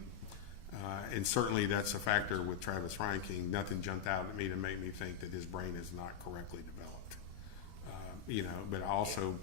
and certainly that's a factor with Travis Reinking, nothing jumped out at me to make me think that his brain is not correctly developed. But also,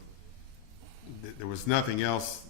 there was nothing else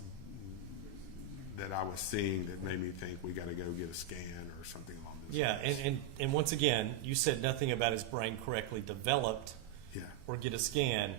that I was seeing that made me think we got to go get a scan or something along those lines. Yeah, and once again, you said nothing about his brain correctly developed, Yeah. or get a scan,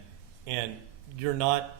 and you're not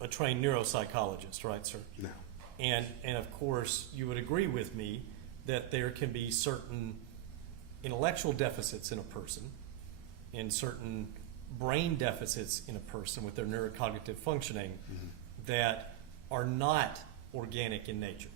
a trained neuropsychologist, right, sir? No. And of course, you would agree with me that there can be certain intellectual deficits in a person and certain brain deficits in a person with their neurocognitive functioning that are not organic in nature,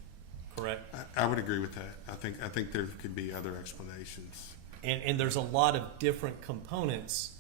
correct? I would agree with that. I think there could be other explanations. And there's a lot of different components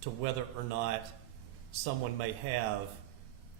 to whether or not someone may have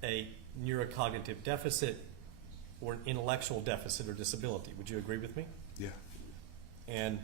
a neurocognitive deficit or an intellectual deficit or disability. Would you agree with me? Yeah. And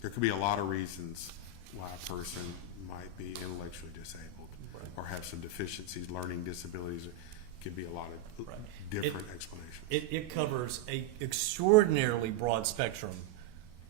There could be a lot of reasons why a person might be intellectually disabled Right. or have some deficiencies, learning disabilities. It could be a lot of Right. different explanations. it covers a extraordinarily broad spectrum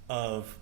of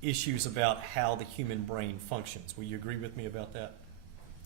issues about how the human brain functions. Will you agree with me about that?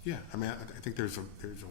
Yeah, I mean, I think there's a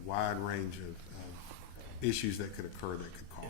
wide range of issues that could occur that could cause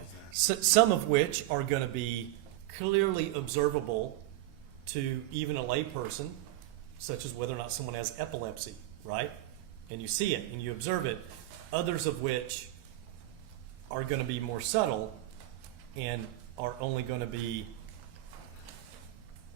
that. Some of which are going to be clearly observable to even a layperson, such as whether or not someone has epilepsy, right? And you see it and you observe it. Others of which are going to be more subtle and are only going to be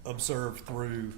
observed through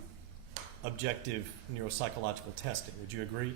objective neuropsychological testing. Would you agree?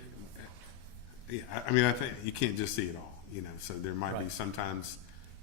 Yeah, I mean, I think you can't just see it all, you know, so there might be Right. sometimes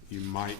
you might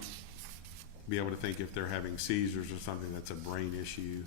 be able to think if they're having seizures or something, that's a brain issue,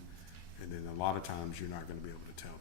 and then a lot of times you're not going to be able to tell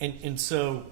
that. And so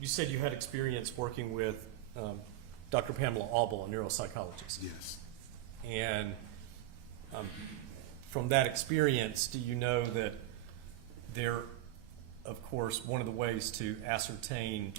you said you had experience working with Dr. Pamela Auble, a neuropsychologist. Yes. And from that experience, do you know that there, of course, one of the ways to ascertain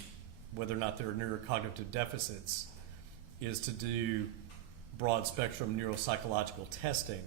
whether or not there are neurocognitive deficits is to do broad spectrum neuropsychological testing,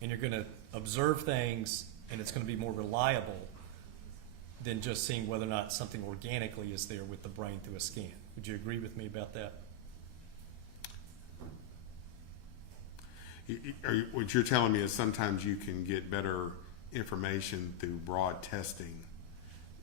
and you're going to observe things, and it's going to be more reliable than just seeing whether or not something organically is there with the brain through a scan. Would you agree with me about that? What you're telling me is sometimes you can get better information through broad testing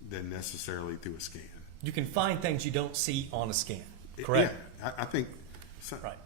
than necessarily through a scan. You can find things you don't see on a scan, correct? Yeah, I think. So, Right.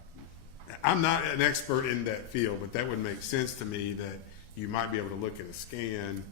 I'm not an expert in that field, but that would make sense to me that you might be able to look at a scan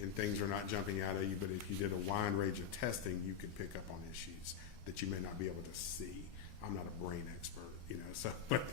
and things are not jumping out at you, but if you did a wide range of testing, you could pick up on issues that you may not be able to see. I'm not a brain expert, you know, so, but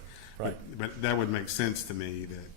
that would make sense to me that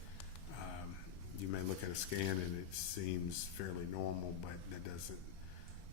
you may look at a scan and it seems fairly normal, but that doesn't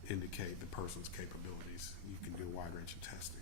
indicate the person's capabilities. You can do a wide range of testing.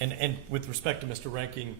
And with respect to Mr. Reinking,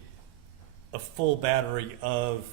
a full battery of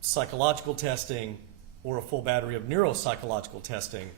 psychological testing or a full battery of neuropsychological testing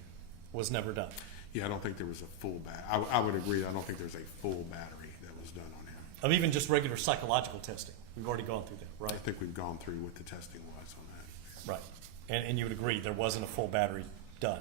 was never done. Yeah, I don't think there was a full I would agree. I don't think there's a full battery that was done on him. Of even just regular psychological testing. We've already gone through that, right? I think we've gone through what the testing was on that. Right. And you would agree there wasn't a full battery done.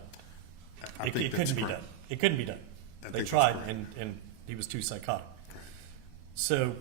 I It think that's couldn't be correct. done. It couldn't be done. I They think that's tried correct. and he was too psychotic. Correct. So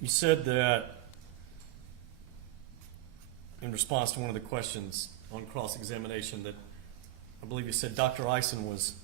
you said that in response to one of the questions on cross-examination that I believe you said Dr. Eisen was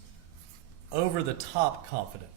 over the top confident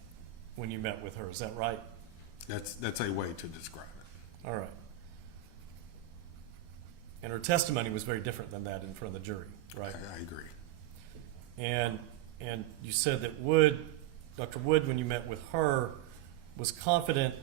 when you met with her. Is that right? That's a way to describe it. All right. And her testimony was very different than that in front of the jury, right? I agree. And you said that Dr. Wood, when you met with her, was confident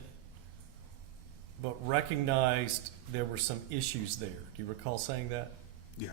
but recognized there were some issues there. Do you recall saying that? Yeah.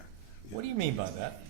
What do you mean by that?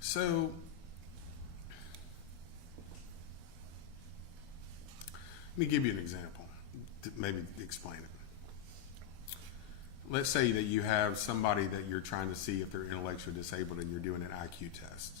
So, let me give you an example to maybe explain it. Let's say that you have somebody that you're trying to see if they're intellectually disabled and you're doing an IQ test.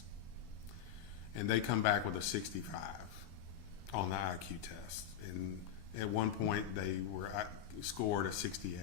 And they come back with a 65 on the IQ test. And at one point they were scored a 68.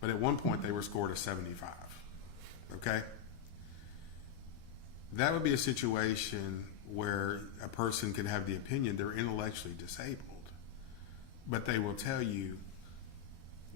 But at one point they were scored a 75. Okay? That would be a situation where a person can have the opinion they're intellectually disabled, but they will tell you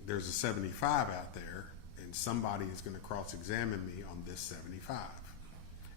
there's a 75 out there and somebody is going to cross-examine me on this 75,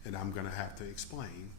and I'm going to have to explain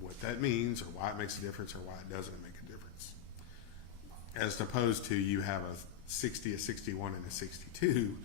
what that means or why it makes a difference or why it doesn't make a difference, as opposed to you have a 60, a 61, and a 62.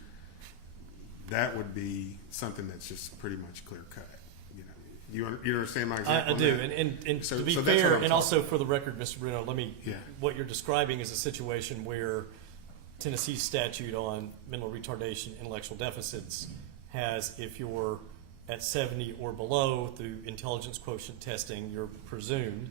That would be something that's just pretty much clear cut. You understand my example? I do, and So- to be so that's what fair, I'm and talking also for the record, Mr. Bruno, Yeah. what you're describing is a situation where Tennessee statute on mental retardation, intellectual deficits has, if you're at 70 or below through intelligence quotient testing, you're presumed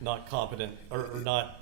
not competent or not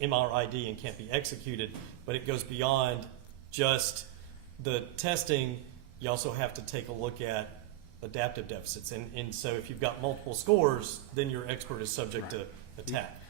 MRID and can't be executed, but it goes beyond just the testing. You also have to take a look at adaptive deficits. And so if you've got multiple scores, then your expert is subject to attack.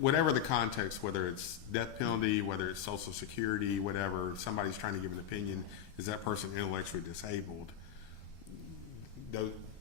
Whatever the context, whether it's death penalty, whether it's Social Security, whatever, somebody's trying to give an opinion, is that person intellectually disabled?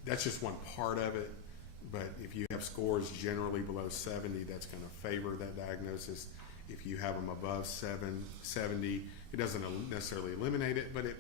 That's just one part of it. But if you have scores generally below 70, that's going to favor that diagnosis. If you have them above 70, it doesn't necessarily eliminate it, but it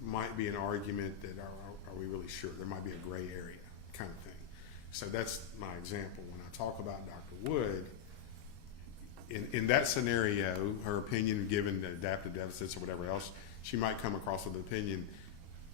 might be an argument that are we really sure? There might be a gray area kind of thing. So that's my example. When I talk about Dr. Wood, in that scenario, her opinion, given the adaptive deficits or whatever else, she might come across with an opinion,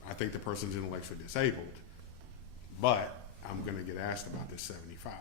I think the person's intellectually disabled, but I'm going to get asked about this 75.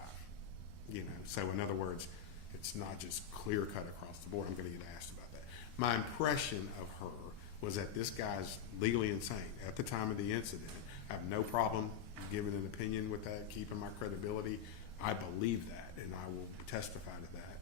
So in other words, it's not just clear cut across the board. I'm going to get asked about that. My impression of her was that this guy's legally insane at the time of the incident. I have no problem giving an opinion with that, keeping my credibility. I believe that, and I will testify to that.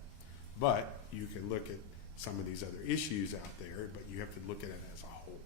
But you can look at some of these other issues out there, but you have to look at it as a whole.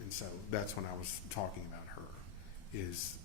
And so that's when I was talking about her, is,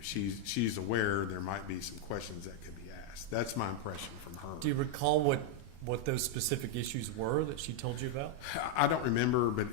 she's aware there might be some questions that could be asked. That's my impression from her. Do you recall what those specific issues were that she told you about? I don't remember, but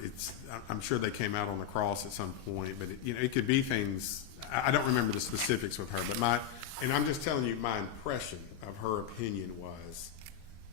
I'm sure they came out on the cross at some point. But it could be things. I don't remember the specifics with her, but and I'm just telling you, my impression of her opinion was,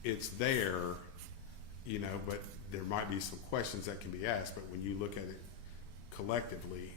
it's there, but there might be some questions that can be asked. But when you look at it collectively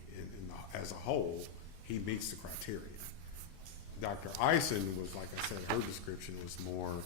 as a whole, he meets the criteria. Dr. Eisen was, like I said, her description was more,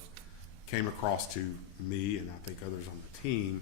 came across to me and I think others on the team,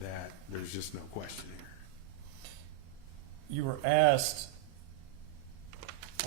that there's just no question here. You were asked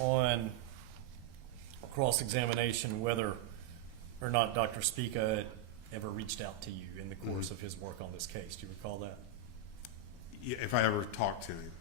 on cross-examination whether or not Dr. Spica had ever reached out to you in the course of his work on this case. Do you recall that? Yeah, if I ever talked to him.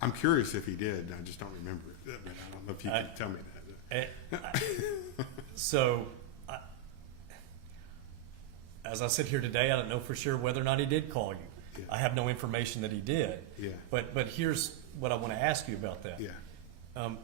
I'm curious if he did. I just don't remember it. But I don't know if you can tell me that. So, as I sit here today, I don't know for sure whether or not he did call you. Yeah. I have no information that he did. Yeah. But here's what I want to ask you about that. Yeah. And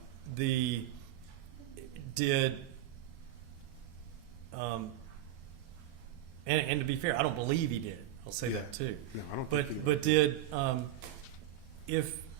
to be fair, I don't believe he did. I'll say that too. No, I don't think he did. But did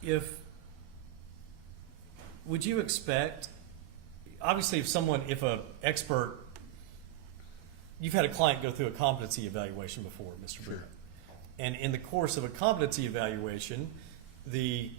if would you expect, obviously, if a expert, you've had a client go through a competency evaluation before, Mr. Brewer. And in the course of a competency evaluation, the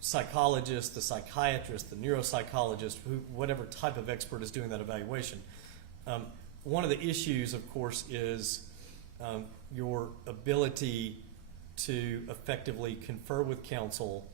psychologist, the psychiatrist, the neuropsychologist, whatever type of expert is doing that evaluation, one of the issues, of course, is your ability to effectively confer with counsel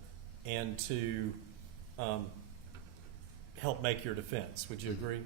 and to help make your defense. Would you agree?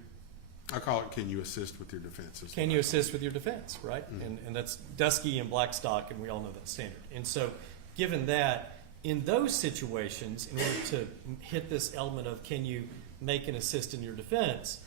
I call it, can you assist with your defense? Can you assist with your defense, right? And that's Dusky and Blackstock, and we all know that standard. And so given that, in those situations, in order to hit this element of can you make and assist in your defense,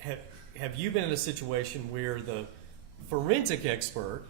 have you been in a situation where the forensic expert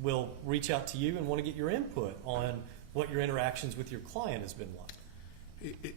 will reach out to you and want to get your input on what your interactions with your client has been like?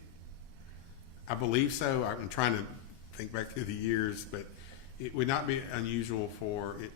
I believe so. I'm trying to think back through the years, but it would not be unusual for it.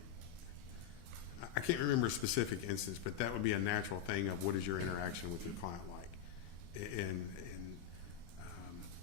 I can't remember a specific instance, but that would be a natural thing of what is your interaction with your client like. And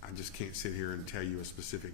I just can't sit here and tell you a specific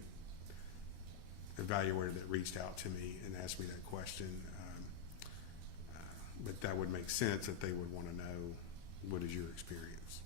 evaluator that reached out to me and asked me that question. But that would make sense that they would want to know, what is your experience?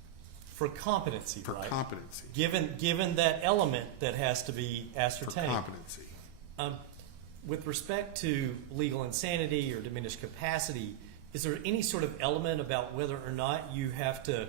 For competency, For right? competency. Given that element that has to be ascertained. For competency. With respect to legal insanity or diminished capacity, is there any sort of element about whether or not you have to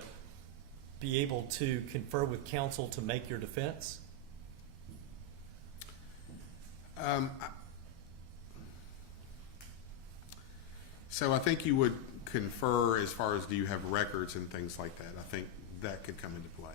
be able to confer with counsel to make your defense? So I think you would confer as far as do you have records and things like that. I think that could come into play.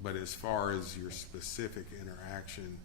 But as far as your specific interaction,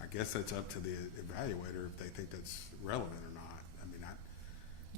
I guess that's up to the evaluator if they think that's relevant or not. I mean,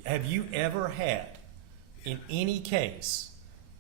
Have you ever had, in any case,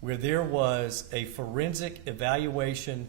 where there was a forensic evaluation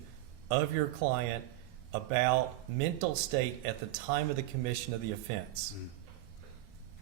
of your client about mental state at the time of the commission of the offense?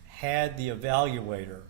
Had the evaluator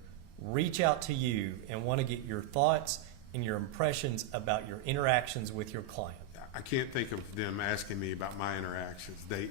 reach out to you and want to get your thoughts and your impressions about your interactions with your client? I can't think of them asking me about my interactions. I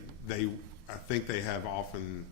think they have often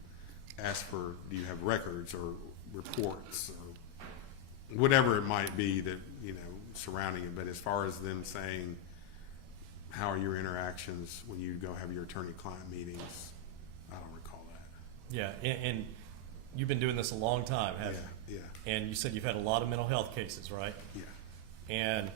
asked for, do you have records or reports or whatever it might be that, surrounding it. But as far as them saying, how are your interactions when you go have your attorney-client meetings, I don't recall that. Yeah, and you've been doing this a long time, haven't you? Yeah, And you said you've had a lot of mental health cases, right? yeah. And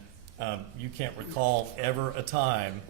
you can't recall ever a time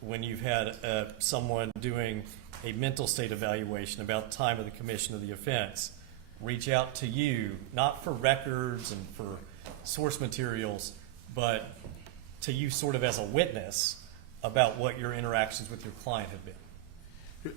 when you've had someone doing a mental state evaluation about the time of the commission of the offense reach out to you, not for records and for source materials, but to you sort of as a witness about what your interactions with your client have been.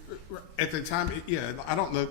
At the time, yeah, I don't know.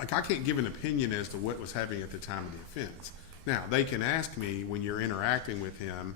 I can't give an opinion as to what was happening at the time of the offense. Now, they can ask me when you're interacting with him,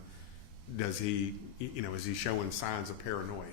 does he, is he showing signs of paranoia?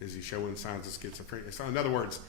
Is he showing signs of schizophrenia? So, in other words,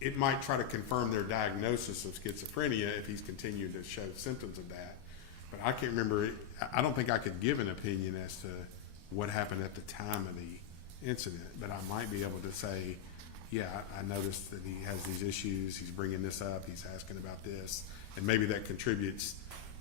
it might try to confirm their diagnosis of schizophrenia if he's continued to show symptoms of that. But I can't remember. I don't think I could give an opinion as to what happened at the time of the incident. But I might be able to say, yeah, I noticed that he has these issues. He's bringing this up. He's asking about this. And maybe that contributes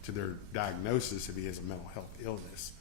to their diagnosis if he has a mental health illness.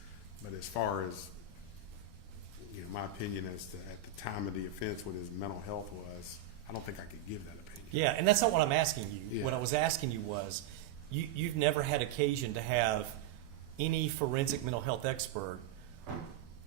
But as far as, my opinion as to at the time of the offense what his mental health was, I don't think I could give that opinion. Yeah, and that's not what I'm asking you. Yeah. What I was asking you was, you've never had occasion to have any forensic mental health expert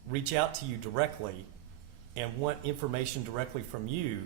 reach out to you directly and want information directly from you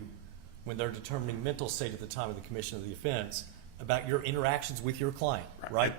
when they're determining mental state at the time of the commission of the offense about your interactions with your client, right?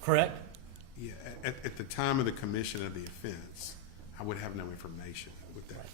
Correct? Yeah, at the time of the commission of the offense, I would have no information with that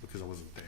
because I wasn't there.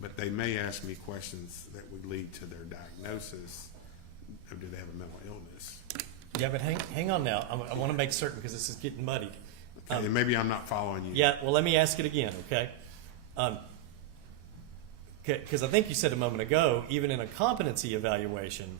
But they may ask me questions that would lead to their diagnosis of do they have a mental illness. Yeah, but hang on now. I want to make certain because this is getting muddied. And maybe I'm not following you. Yeah, well, let me ask it again, okay? Because I think you said a moment ago, even in a competency evaluation,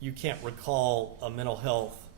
you can't recall a mental health,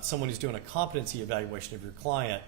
someone who's doing a competency evaluation of your client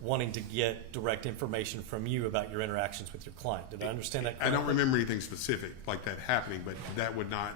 wanting to get direct information from you about your interactions with your client. Did I understand that I correctly? don't remember anything specific like that happening, but that would not,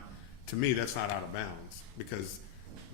to me, that's not out of bounds because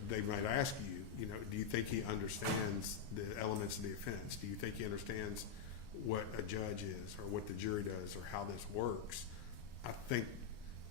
they might ask you, do you think he understands the elements of the offense? Do you think he understands what a judge is or what the jury does or how this works? I think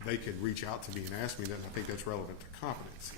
they could reach out to me and ask me that, and I think that's relevant to competency.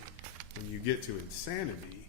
When you get to insanity,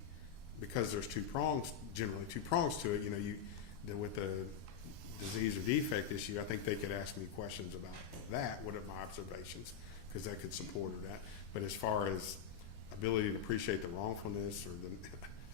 because there's generally two prongs to it, with the disease or defect issue, I think they could ask me questions about that, what are my observations, because that could support that. But as far as ability to appreciate the wrongfulness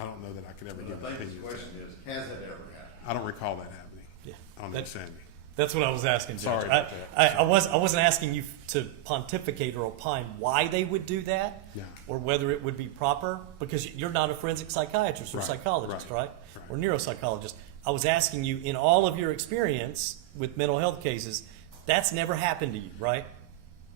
I don't know that I could ever give an I think opinion. the question is, has that ever happened? I don't recall that happening Yeah. on the insanity. That's what I was asking, Judge. Sorry about that. I wasn't asking you to pontificate or opine why they would do that, Yeah. or whether it would be proper, because you're not a forensic psychiatrist or Right, psychologist, right, right? right. Or neuropsychologist. I was asking you, in all of your experience with mental health cases, that's never happened to you, right?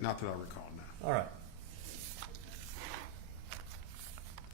Not that I recall, no. All right.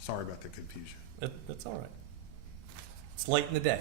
Sorry about the confusion. That's all right. It's late in the day.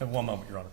Have one moment, Your Honor.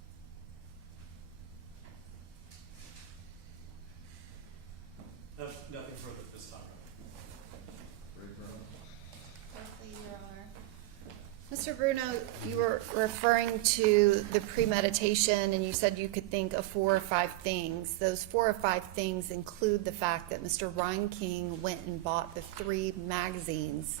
Your Honor. Mr. Bruno, you were referring to the premeditation, and you said you could think of 4 or 5 things. Those 4 or 5 things include the fact that Mr. Reinking went and bought the 3 magazines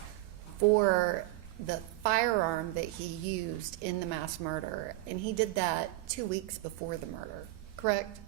for the firearm that he used in the mass murder, and he did that 2 weeks before the murder, correct?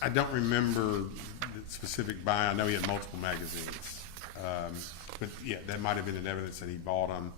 I don't remember the specific buy. I know he had multiple magazines. But yeah, that might have been an evidence that he bought them.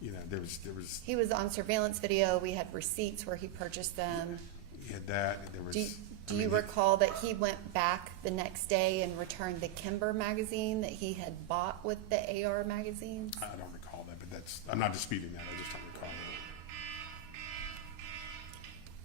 You know, there was, He was on surveillance video. We had receipts where he purchased them. he had that, there was. Do I you mean, recall that he went back the next day and returned the Kimber magazine that he had bought with the AR magazines? I don't recall that, but I'm not disputing that, I just don't recall that.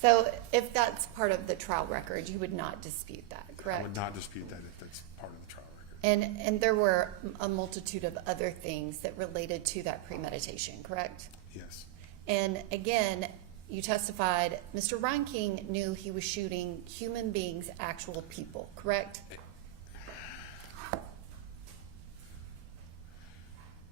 So if that's part of the trial record, you would not dispute that, I correct? would not dispute that if that's part of the trial record. And there were a multitude of other things that related to that premeditation, correct? Yes, And again, you testified, Mr. Reinking knew he was shooting human beings, actual people, correct?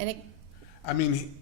And it, I mean,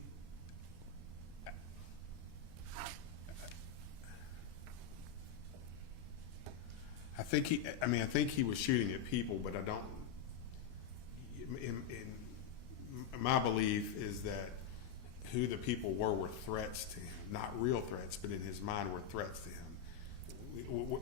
I think he was shooting at people, but I don't, in my belief is that who the people were threats to him, not real threats, but in his mind were threats to him.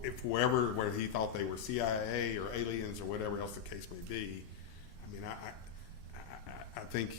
If where he thought they were CIA or aliens or whatever else the case may be, I mean, I think,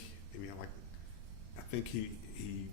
I think he, you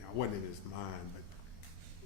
know, it wasn't in his mind, but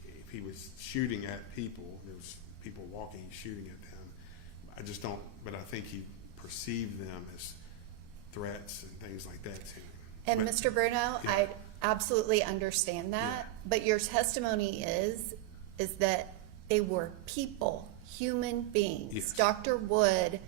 if he was shooting at people, there was people walking, shooting at them. I just don't, but I think he perceived them as threats and things like that to him. and But- Mr. Bruno, yeah. I absolutely understand that, Yeah. but your testimony is that they were people, human beings. Yes. Dr. Wood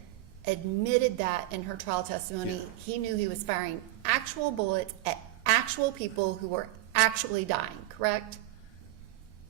admitted that in her trial testimony. Yeah. He knew he was firing actual bullets at actual people who were actually dying, correct?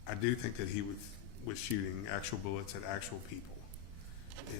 I do think that he was shooting actual bullets at actual people.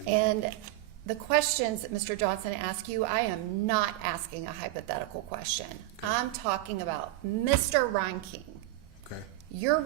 And the questions that Mr. Johnson asked you, I am not asking a hypothetical question. I'm talking about Mr. Reinking. Okay, Your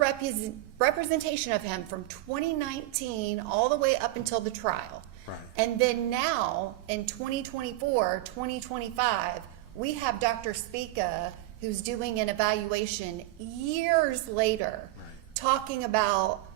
representation of him from 2019 all the way up until the trial. right. And then now, in 2024, 2025, we have Dr. Spica, who's doing an evaluation years later, Right. talking about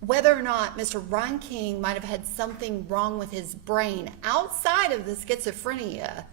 whether or not Mr. Reinking might have had something wrong with his brain outside of the schizophrenia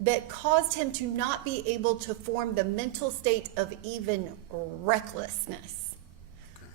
that caused him to not be able to form the mental state of even recklessness.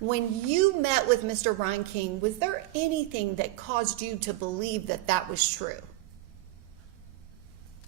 When you met with Mr. Reinking, was there anything that caused you to believe that that was true?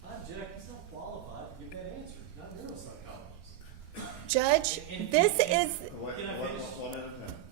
I object, he's not qualified to give that answer, he's not a neuropsychologist. Judge, And- this is, Can I finish? One at a time.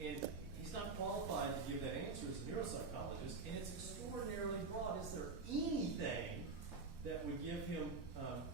And he's not qualified to give that answer as a neuropsychologist, and it's extraordinarily broad. Is there anything that would give him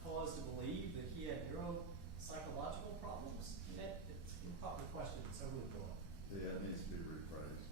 cause to believe that he had neuropsychological problems? It's an improper question, it's overly broad. Yeah, it needs to be rephrased.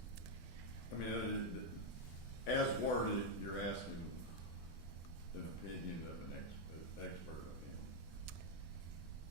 I mean, as worded, you're asking an opinion of an expert opinion.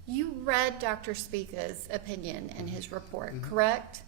you read Dr. Spica's opinion in his report, correct?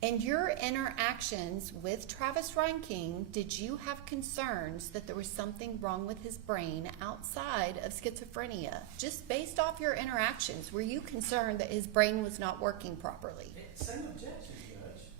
In your interactions with Travis Reinking, did you have concerns that there was something wrong with his brain outside of schizophrenia? Just based off your interactions, were you concerned that his brain was not working properly? Same objection,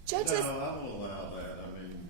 Judge. Judges, No, I won't allow that. I mean,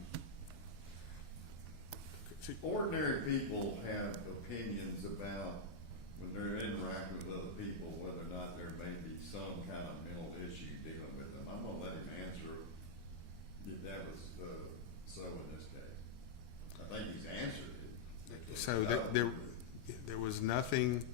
See, ordinary people have opinions about when they're interacting with other people, whether or not there may be some kind of mental issue dealing with them. I'm gonna let him answer if that was, so in this case. I think he's answered it. So there was nothing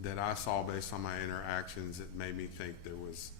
that I saw based on my interactions that made me think there was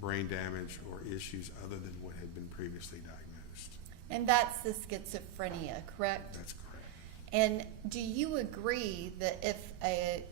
brain damage or issues other than what had been previously diagnosed. and that's the schizophrenia, correct? That's correct. And do you agree that if a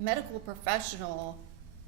medical professional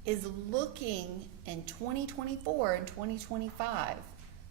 is looking in 2024 and 2025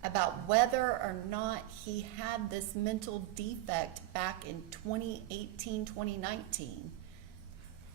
about whether or not he had this mental defect back in 2018, 2019,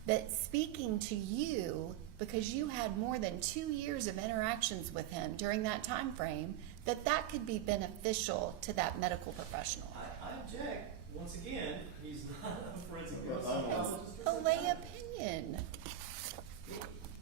that speaking to you, because you had more than 2 years of interactions with him during that time frame, that could be beneficial to that medical professional. I object. Once again, he's not a forensic Well, I'm not- neuropsychologist. A lay opinion.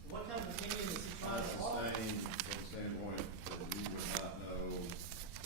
What kind of opinion is he trying I'm to offer? saying from the standpoint that you would not know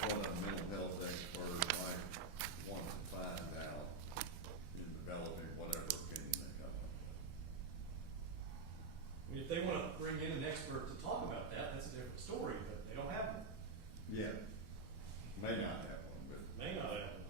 what a mental health expert might want to find out in developing whatever opinion they come up with. I mean, if they want to bring in an expert to talk about that, that's a different story, but they don't have one. Yeah, may not have one, but May not have one.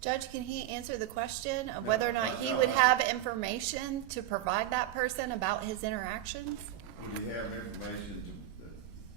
Judge, can he answer the question of No, whether or not he no, would I- have information to provide that person about his interactions? would you have information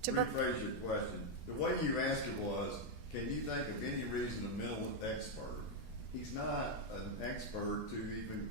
To to pro- rephrase your question? The way you asked it was, can you think of any reason a mental expert, he's not an expert to even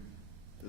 to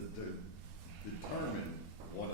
determine what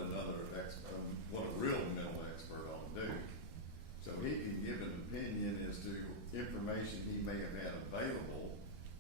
what a real mental expert ought to do. So he can give an opinion as to information he may have had available,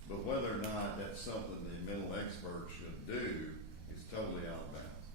but whether or not that's something the mental expert should do is totally out of bounds.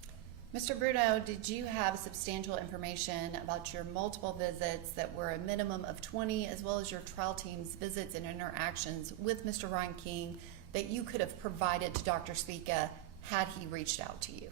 Mr. Bruno, did you have substantial information about your multiple visits that were a minimum of 20, as well as your trial team's visits and interactions with Mr. Reinking that you could have provided to Dr. Spica had he reached out to you?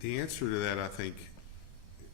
The answer to that, I think,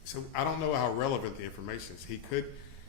so I don't know how relevant the information is. He could,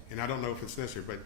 and I don't know if it's necessary, but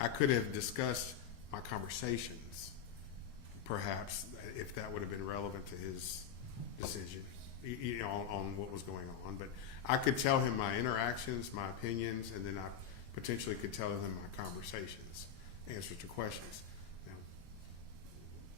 I could have discussed my conversations, perhaps, if that would have been relevant to his decision, on what was going on. But I could tell him my interactions, my opinions, and then I potentially could tell him my conversations, answers to questions. Now,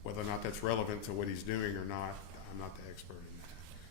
whether or not that's relevant to what he's doing or not, I'm not the expert in that.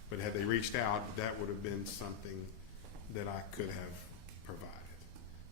But had they reached out, that would have been something that I could have provided.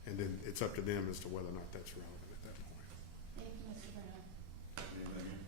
And then it's up to them as to whether or not that's relevant at that point. Thank you, Mr. Bruno. Anything?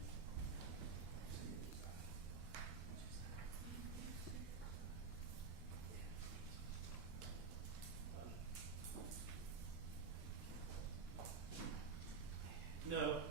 No,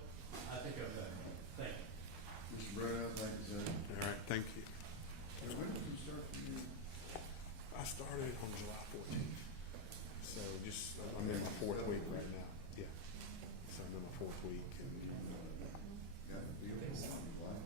I think I'm done. Thank you. Mr. Bruno, thank you, sir. All right, thank you. Hey, when did you start for you? I started on July 14th. So I'm in my 4th week right now. Yeah. So I'm in my 4th week. And Got a deal for one,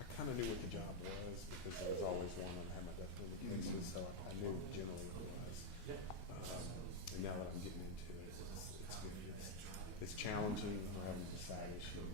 I kind of knew what the job was because there was always one and I had my death penalty cases, so I knew generally what it was. And now that I'm getting into it, it's challenging. We're having to decide issues.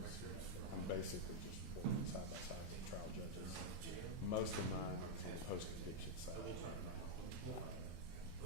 I'm basically just working side by side with trial judges. Most of mine are on the post-conviction side right now.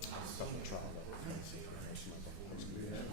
A couple of trial level cases, most of my post-conviction.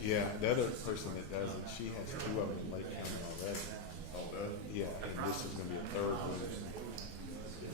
Yeah, the other person that does it, she has 2 of them in Lake County already. Yeah, and this is gonna be a 3rd one.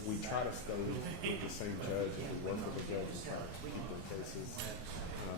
We try to stay with the same judge, and we work with the judge and try to keep their cases.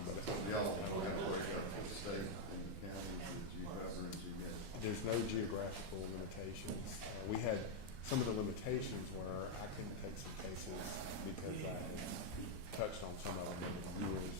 But Y'all have to work up the state and the counties that you cover and you get. there's no geographical limitations. We had some of the limitations where I couldn't take some cases because I had touched on some of them over the years.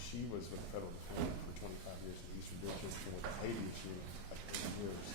She was with the federal defense for 25 years in the Eastern District and with the Haiti issue like 8 years.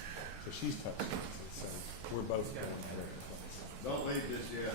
So she's touched cases. So we're both going to have a place. Don't leave this yet.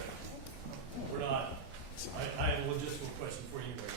We're not, I have a logistical question for you, Ray.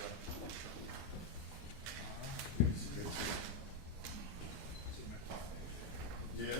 Yes?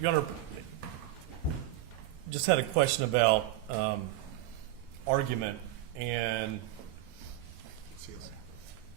Your Honor, just had a question about argument, and See you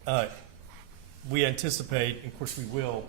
later. we anticipate, of course we will,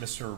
Mr.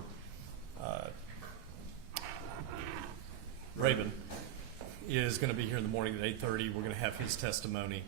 Raven is going to be here in the morning at 8:30. We're going to have his testimony,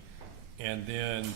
and then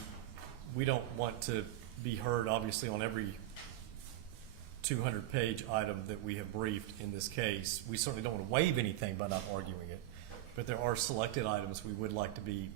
we don't want to be heard, obviously, on every 200-page item that we have briefed in this case. We certainly don't want to waive anything by not arguing it, but there are selected items we would like to be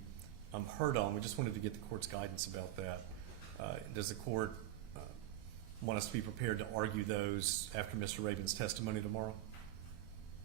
heard on. We just wanted to get the court's guidance about that. Does the court want us to be prepared to argue those after Mr. Raven's testimony tomorrow?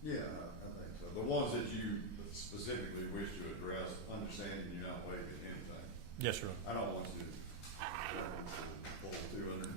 Yeah, I think so. The ones that you specifically wish to address, understanding you're not waiving anything. Yes, Your Honor. I don't want you to pull 200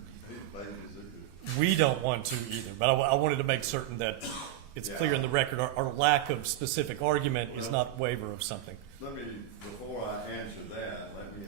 pages. We don't want to either, but I wanted to make certain that it's clear in the record, our lack of specific argument is not waiver of something. Let me, before I answer that, let me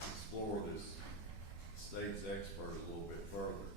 explore this state's expert a little bit further.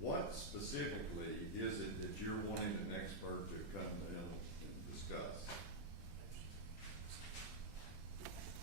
What specifically is it that you're wanting an expert to come in and discuss?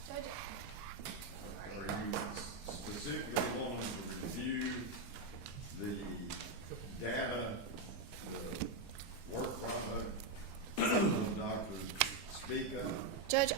Judge, Are you specifically wanting to review the data, the work product of Dr. Speaker? Judge,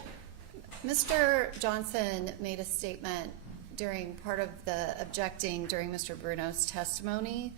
Mr. Johnson made a statement during part of the objecting during Mr. Bruno's testimony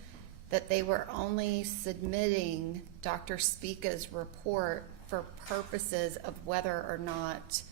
that they were only submitting Dr. Speaka's report for purposes of whether or not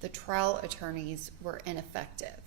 the trial attorneys were ineffective.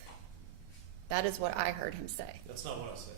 That is what I heard him say. That's not what I said.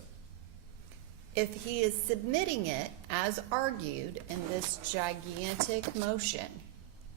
If he is submitting it as argued in this gigantic motion,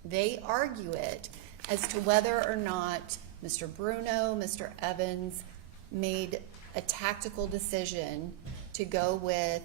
they argue it as to whether or not Mr. Bruno, Mr. Evans made a tactical decision to go with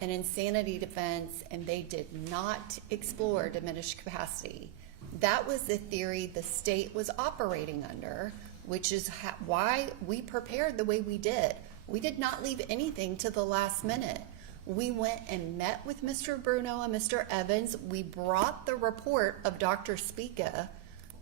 an insanity defense and they did not explore diminished capacity. That was the theory the state was operating under, which is why we prepared the way we did. We did not leave anything to the last minute. We went and met with Mr. Bruno and Mr. Evans. We brought the report of Dr. Speaka.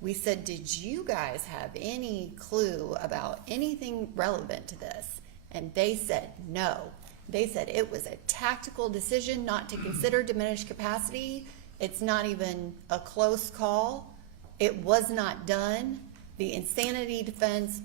We said, did you guys have any clue about anything relevant to this? And they said no. They said it was a tactical decision not to consider diminished capacity. It's not even a close call. It was not done. The insanity defense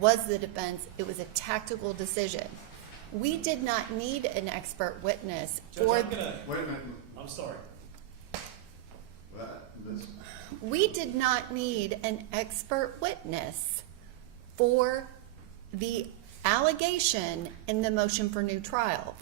was the defense. It was a tactical decision. We did not need an expert witness for. Wait a minute. I'm sorry. Listen. We did not need an expert witness for the allegation in the motion for new trial.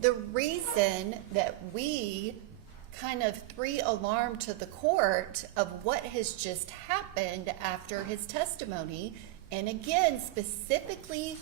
The reason that we kind of alarmed to the court of what has just happened after his testimony, and again, specifically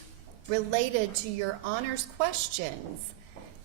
related to your Honor's questions,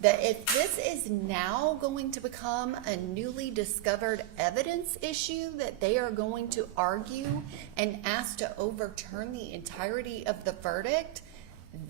that if this is now going to become a newly discovered evidence issue that they are going to argue and ask to overturn the entirety of the verdict,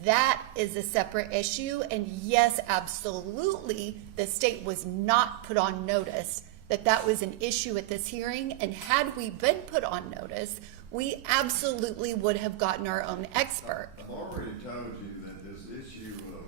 that is a separate issue. And yes, absolutely, the state was not put on notice that that was an issue at this hearing. And had we been put on notice, we absolutely would have gotten our own expert. I've already told you that this issue of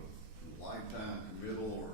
lifetime committal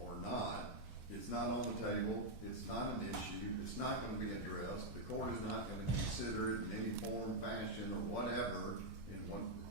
or not, it's not on the table, it's not an issue, it's not gonna be addressed, the court is not gonna consider it in any form, fashion, or whatever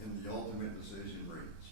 in the ultimate decision reached.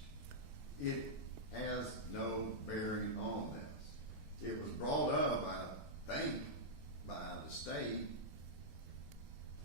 It has no bearing on this. It was brought up, I think, by the state,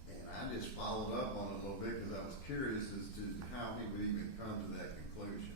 and I just followed up on it a little bit because I was curious as to how he would even come to that conclusion.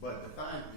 But the fact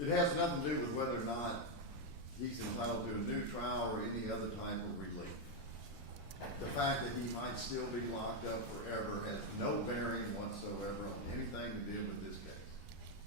it has nothing to do with whether or not he's entitled to a new trial or any other type of relief. The fact that he might still be locked up forever has no bearing whatsoever on anything to do with this case.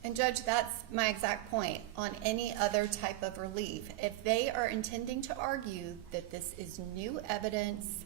And Judge, that's my exact point on any other type of relief. If they are intending to argue that this is new evidence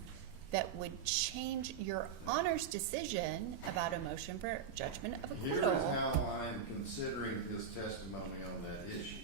that would change your Honor's decision about a motion for judgment of Here acquittal. is how I'm considering his testimony on that issue.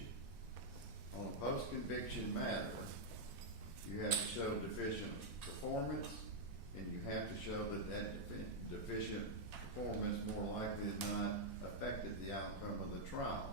On a post-conviction matter, you have to show deficient performance, and you have to show that deficient performance more likely than not affected the outcome of the trial.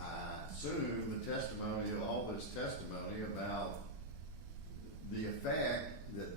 I assume the testimony, all this testimony about the effect that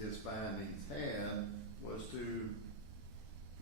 his findings had was to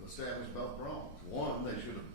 establish both wrongs. One, they should have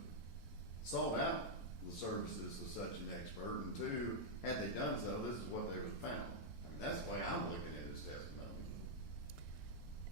sought out the services of such an expert, and two, had they done so, this is what they would have found. I mean, that's the way I'm looking at his testimony.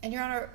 And Your Honor,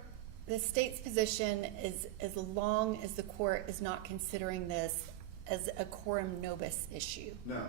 The state's position is as long as the court is not considering this as a quorum nobis issue. No,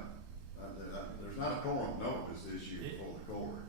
there's not a quorum nobis issue before the court.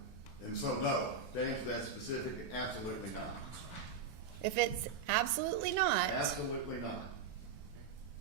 And so, no, to answer that specific, absolutely not. If it's absolutely not, Absolutely not.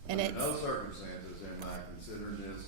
And Under it's- no circumstances am I considering this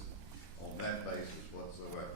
on that basis whatsoever.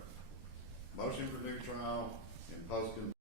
Motion for new trial and posting.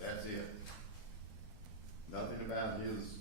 That's it. Nothing about his,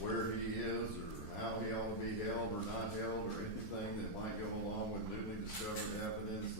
where he is or how he ought to be held or not held or anything that might go along with newly discovered evidence.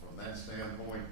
From that standpoint,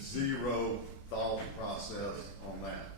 zero thought process on that.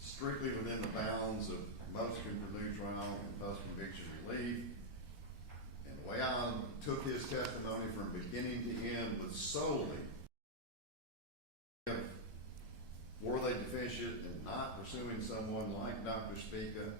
Strictly within the bounds of motion for new trial and post-conviction relief. And the way I took his testimony from beginning to end was solely were they deficient in not pursuing someone like Dr. Spica?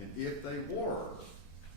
And if they were,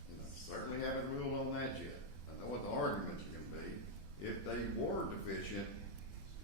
and I certainly haven't ruled on that yet, I know what the arguments are going to be. If they were deficient,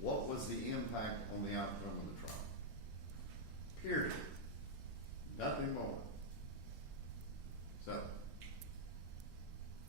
what was the impact on the outcome of the trial? Period. Nothing more. So,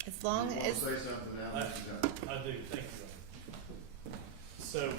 as long you want as, to say something now, Mr. Johnson? I do, thank you. So,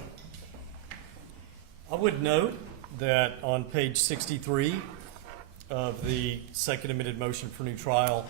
I would note that on page 63 of the second amended motion for new trial,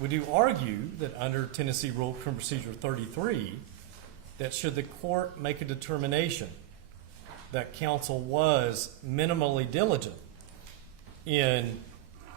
we do argue that under Tennessee Rule Criminal Procedure 33, that should the court make a determination that counsel was minimally diligent in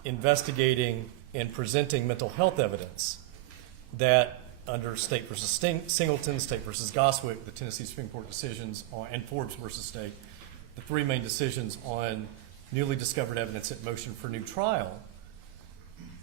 investigating and presenting mental health evidence, that under State versus Singleton, State versus Goswick, the Tennessee Supreme Court decisions, and Forbes versus State, the three main decisions on newly discovered evidence at motion for new trial,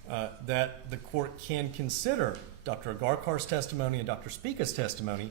that the court can consider Dr. Agarkar's testimony and Dr. Spica's testimony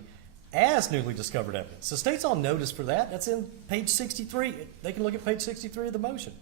as newly discovered evidence. The state's on notice for that. That's in page 63. They can look at page 63 of the motion.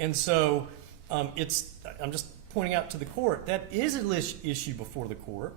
And so I'm just pointing out to the court, that is an issue before the court.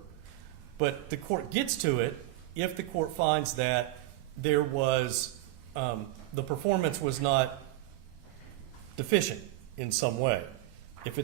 But the court gets to it if the court finds that there was, the performance was not deficient in some way. If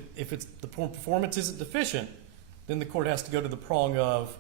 the performance isn't deficient, then the court has to go to the prong of,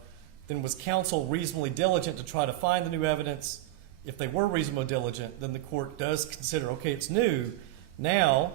then was counsel reasonably diligent to try to find the new evidence? If they were reasonably diligent, then the court does consider, okay, it's new. Now,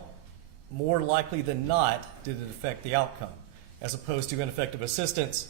more likely than not, did it affect the outcome? As opposed to ineffective assistance,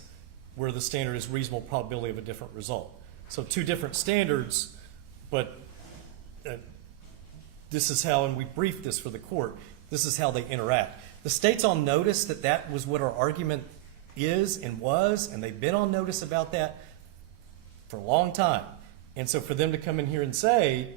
where the standard is reasonable probability of a different result. So two different standards, but this is how, and we briefed this for the court, this is how they interact. The state's on notice that that was what our argument is and was, and they've been on notice about that for a long time. And so for them to come in here and say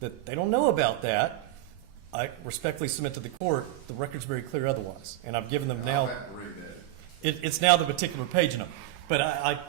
that they don't know about that, I respectfully submit to the court, the record's very clear otherwise. And I've given them now, I'll have to read that. it's now the particular page number. But I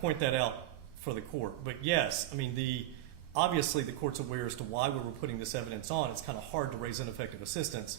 point that out for the court. But yes, I mean, obviously the court's aware as to why we were putting this evidence on. It's kind of hard to raise ineffective assistance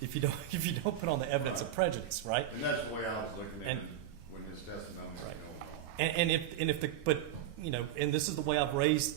if you don't put on the evidence of prejudice, right? And that's the way I was looking at And- it when his testimony was Right. going on. And this is the way I've raised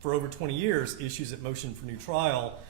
for over 20 years issues at motion for new trial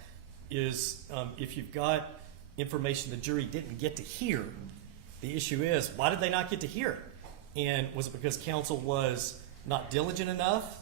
is if you've got information the jury didn't get to hear, the issue is, why did they not get to hear it? And was it because counsel was not diligent enough?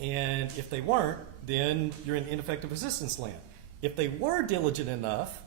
And if they weren't, then you're in ineffective assistance land. If they were diligent enough,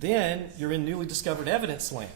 then you're in newly discovered evidence land.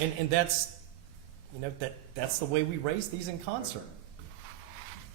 And that's, that's the way we raise these in concert.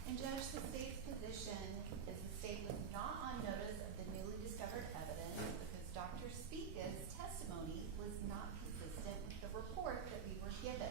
and Judge, the state's position is the state was not on notice of the newly discovered evidence because Dr. Spica's testimony was not consistent with the report that we were given.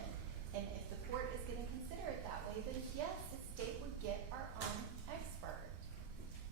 And if the court is going to consider it that way, then yes, the state would get our own expert.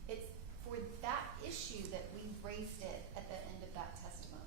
It's for that issue that we raised it at the end of that testimony.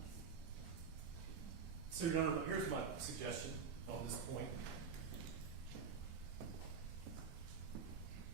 So, Your Honor, here's my suggestion on this point.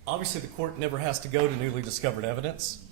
Obviously, the court never has to go to newly discovered evidence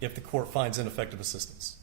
if the court finds ineffective assistance.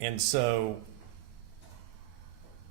And so,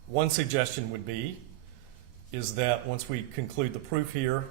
one suggestion would be is that once we conclude the proof here,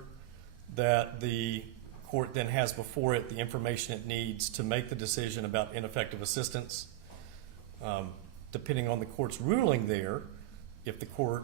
that the court then has before it the information it needs to make the decision about ineffective assistance. Depending on the court's ruling there, if the court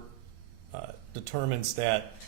determines that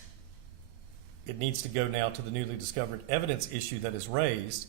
it needs to go now to the newly discovered evidence issue that is raised,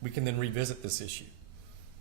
we can then revisit this issue.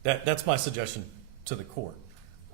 That's my suggestion to the court.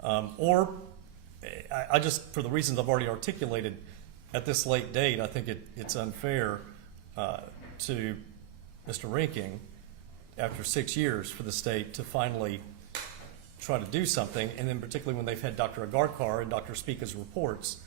Or I just, for the reasons I've already articulated, at this late date, I think it's unfair to Mr. Reinking, after 6 years, for the state to finally try to do something, and then particularly when they've had Dr. Agarkar and Dr. Spica's reports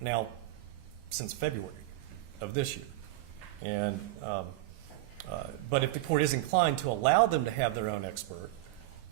now since February of this year. And but if the court is inclined to allow them to have their own expert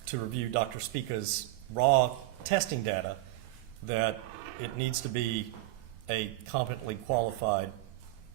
to review Dr. Spica's raw testing data, that it needs to be a competently qualified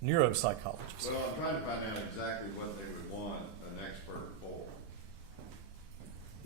neuropsychologist. Well, I'm trying to find out exactly what they would want an expert for.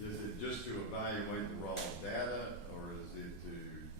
Is it just to evaluate the raw data, or is it to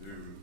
do?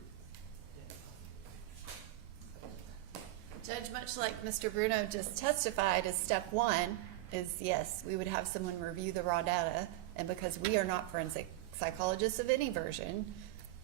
Judge, much like Mr. Bruno just testified, as step one is, yes, we would have someone review the raw data, and because we are not forensic psychologists of any version,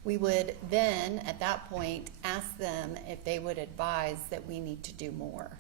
we would then, at that point, ask them if they would advise that we need to do more.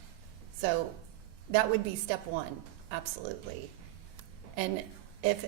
So that would be step one, absolutely. And if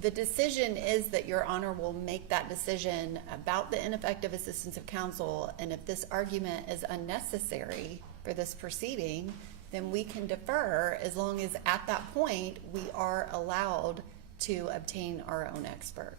the decision is that Your Honor will make that decision about the ineffective assistance of counsel, and if this argument is unnecessary for this proceeding, then we can defer, as long as at that point we are allowed to obtain our own expert.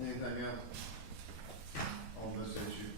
Anything else on this issue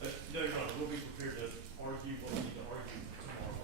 tonight? No, Your Honor, we'll be prepared to argue what we need to argue tomorrow.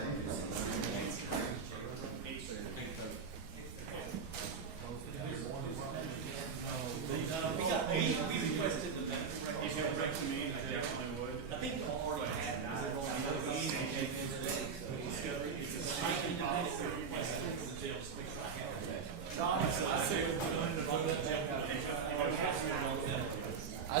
I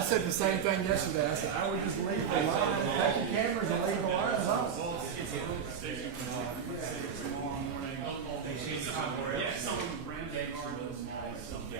said the same thing yesterday. I said, I would just leave the line, take the cameras and leave the lines on.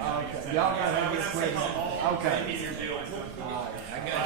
Okay, y'all gotta have this quick. Okay. I got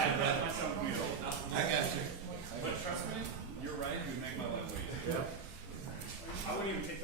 you. But trust me, you're right, you make my life easy. I wouldn't even take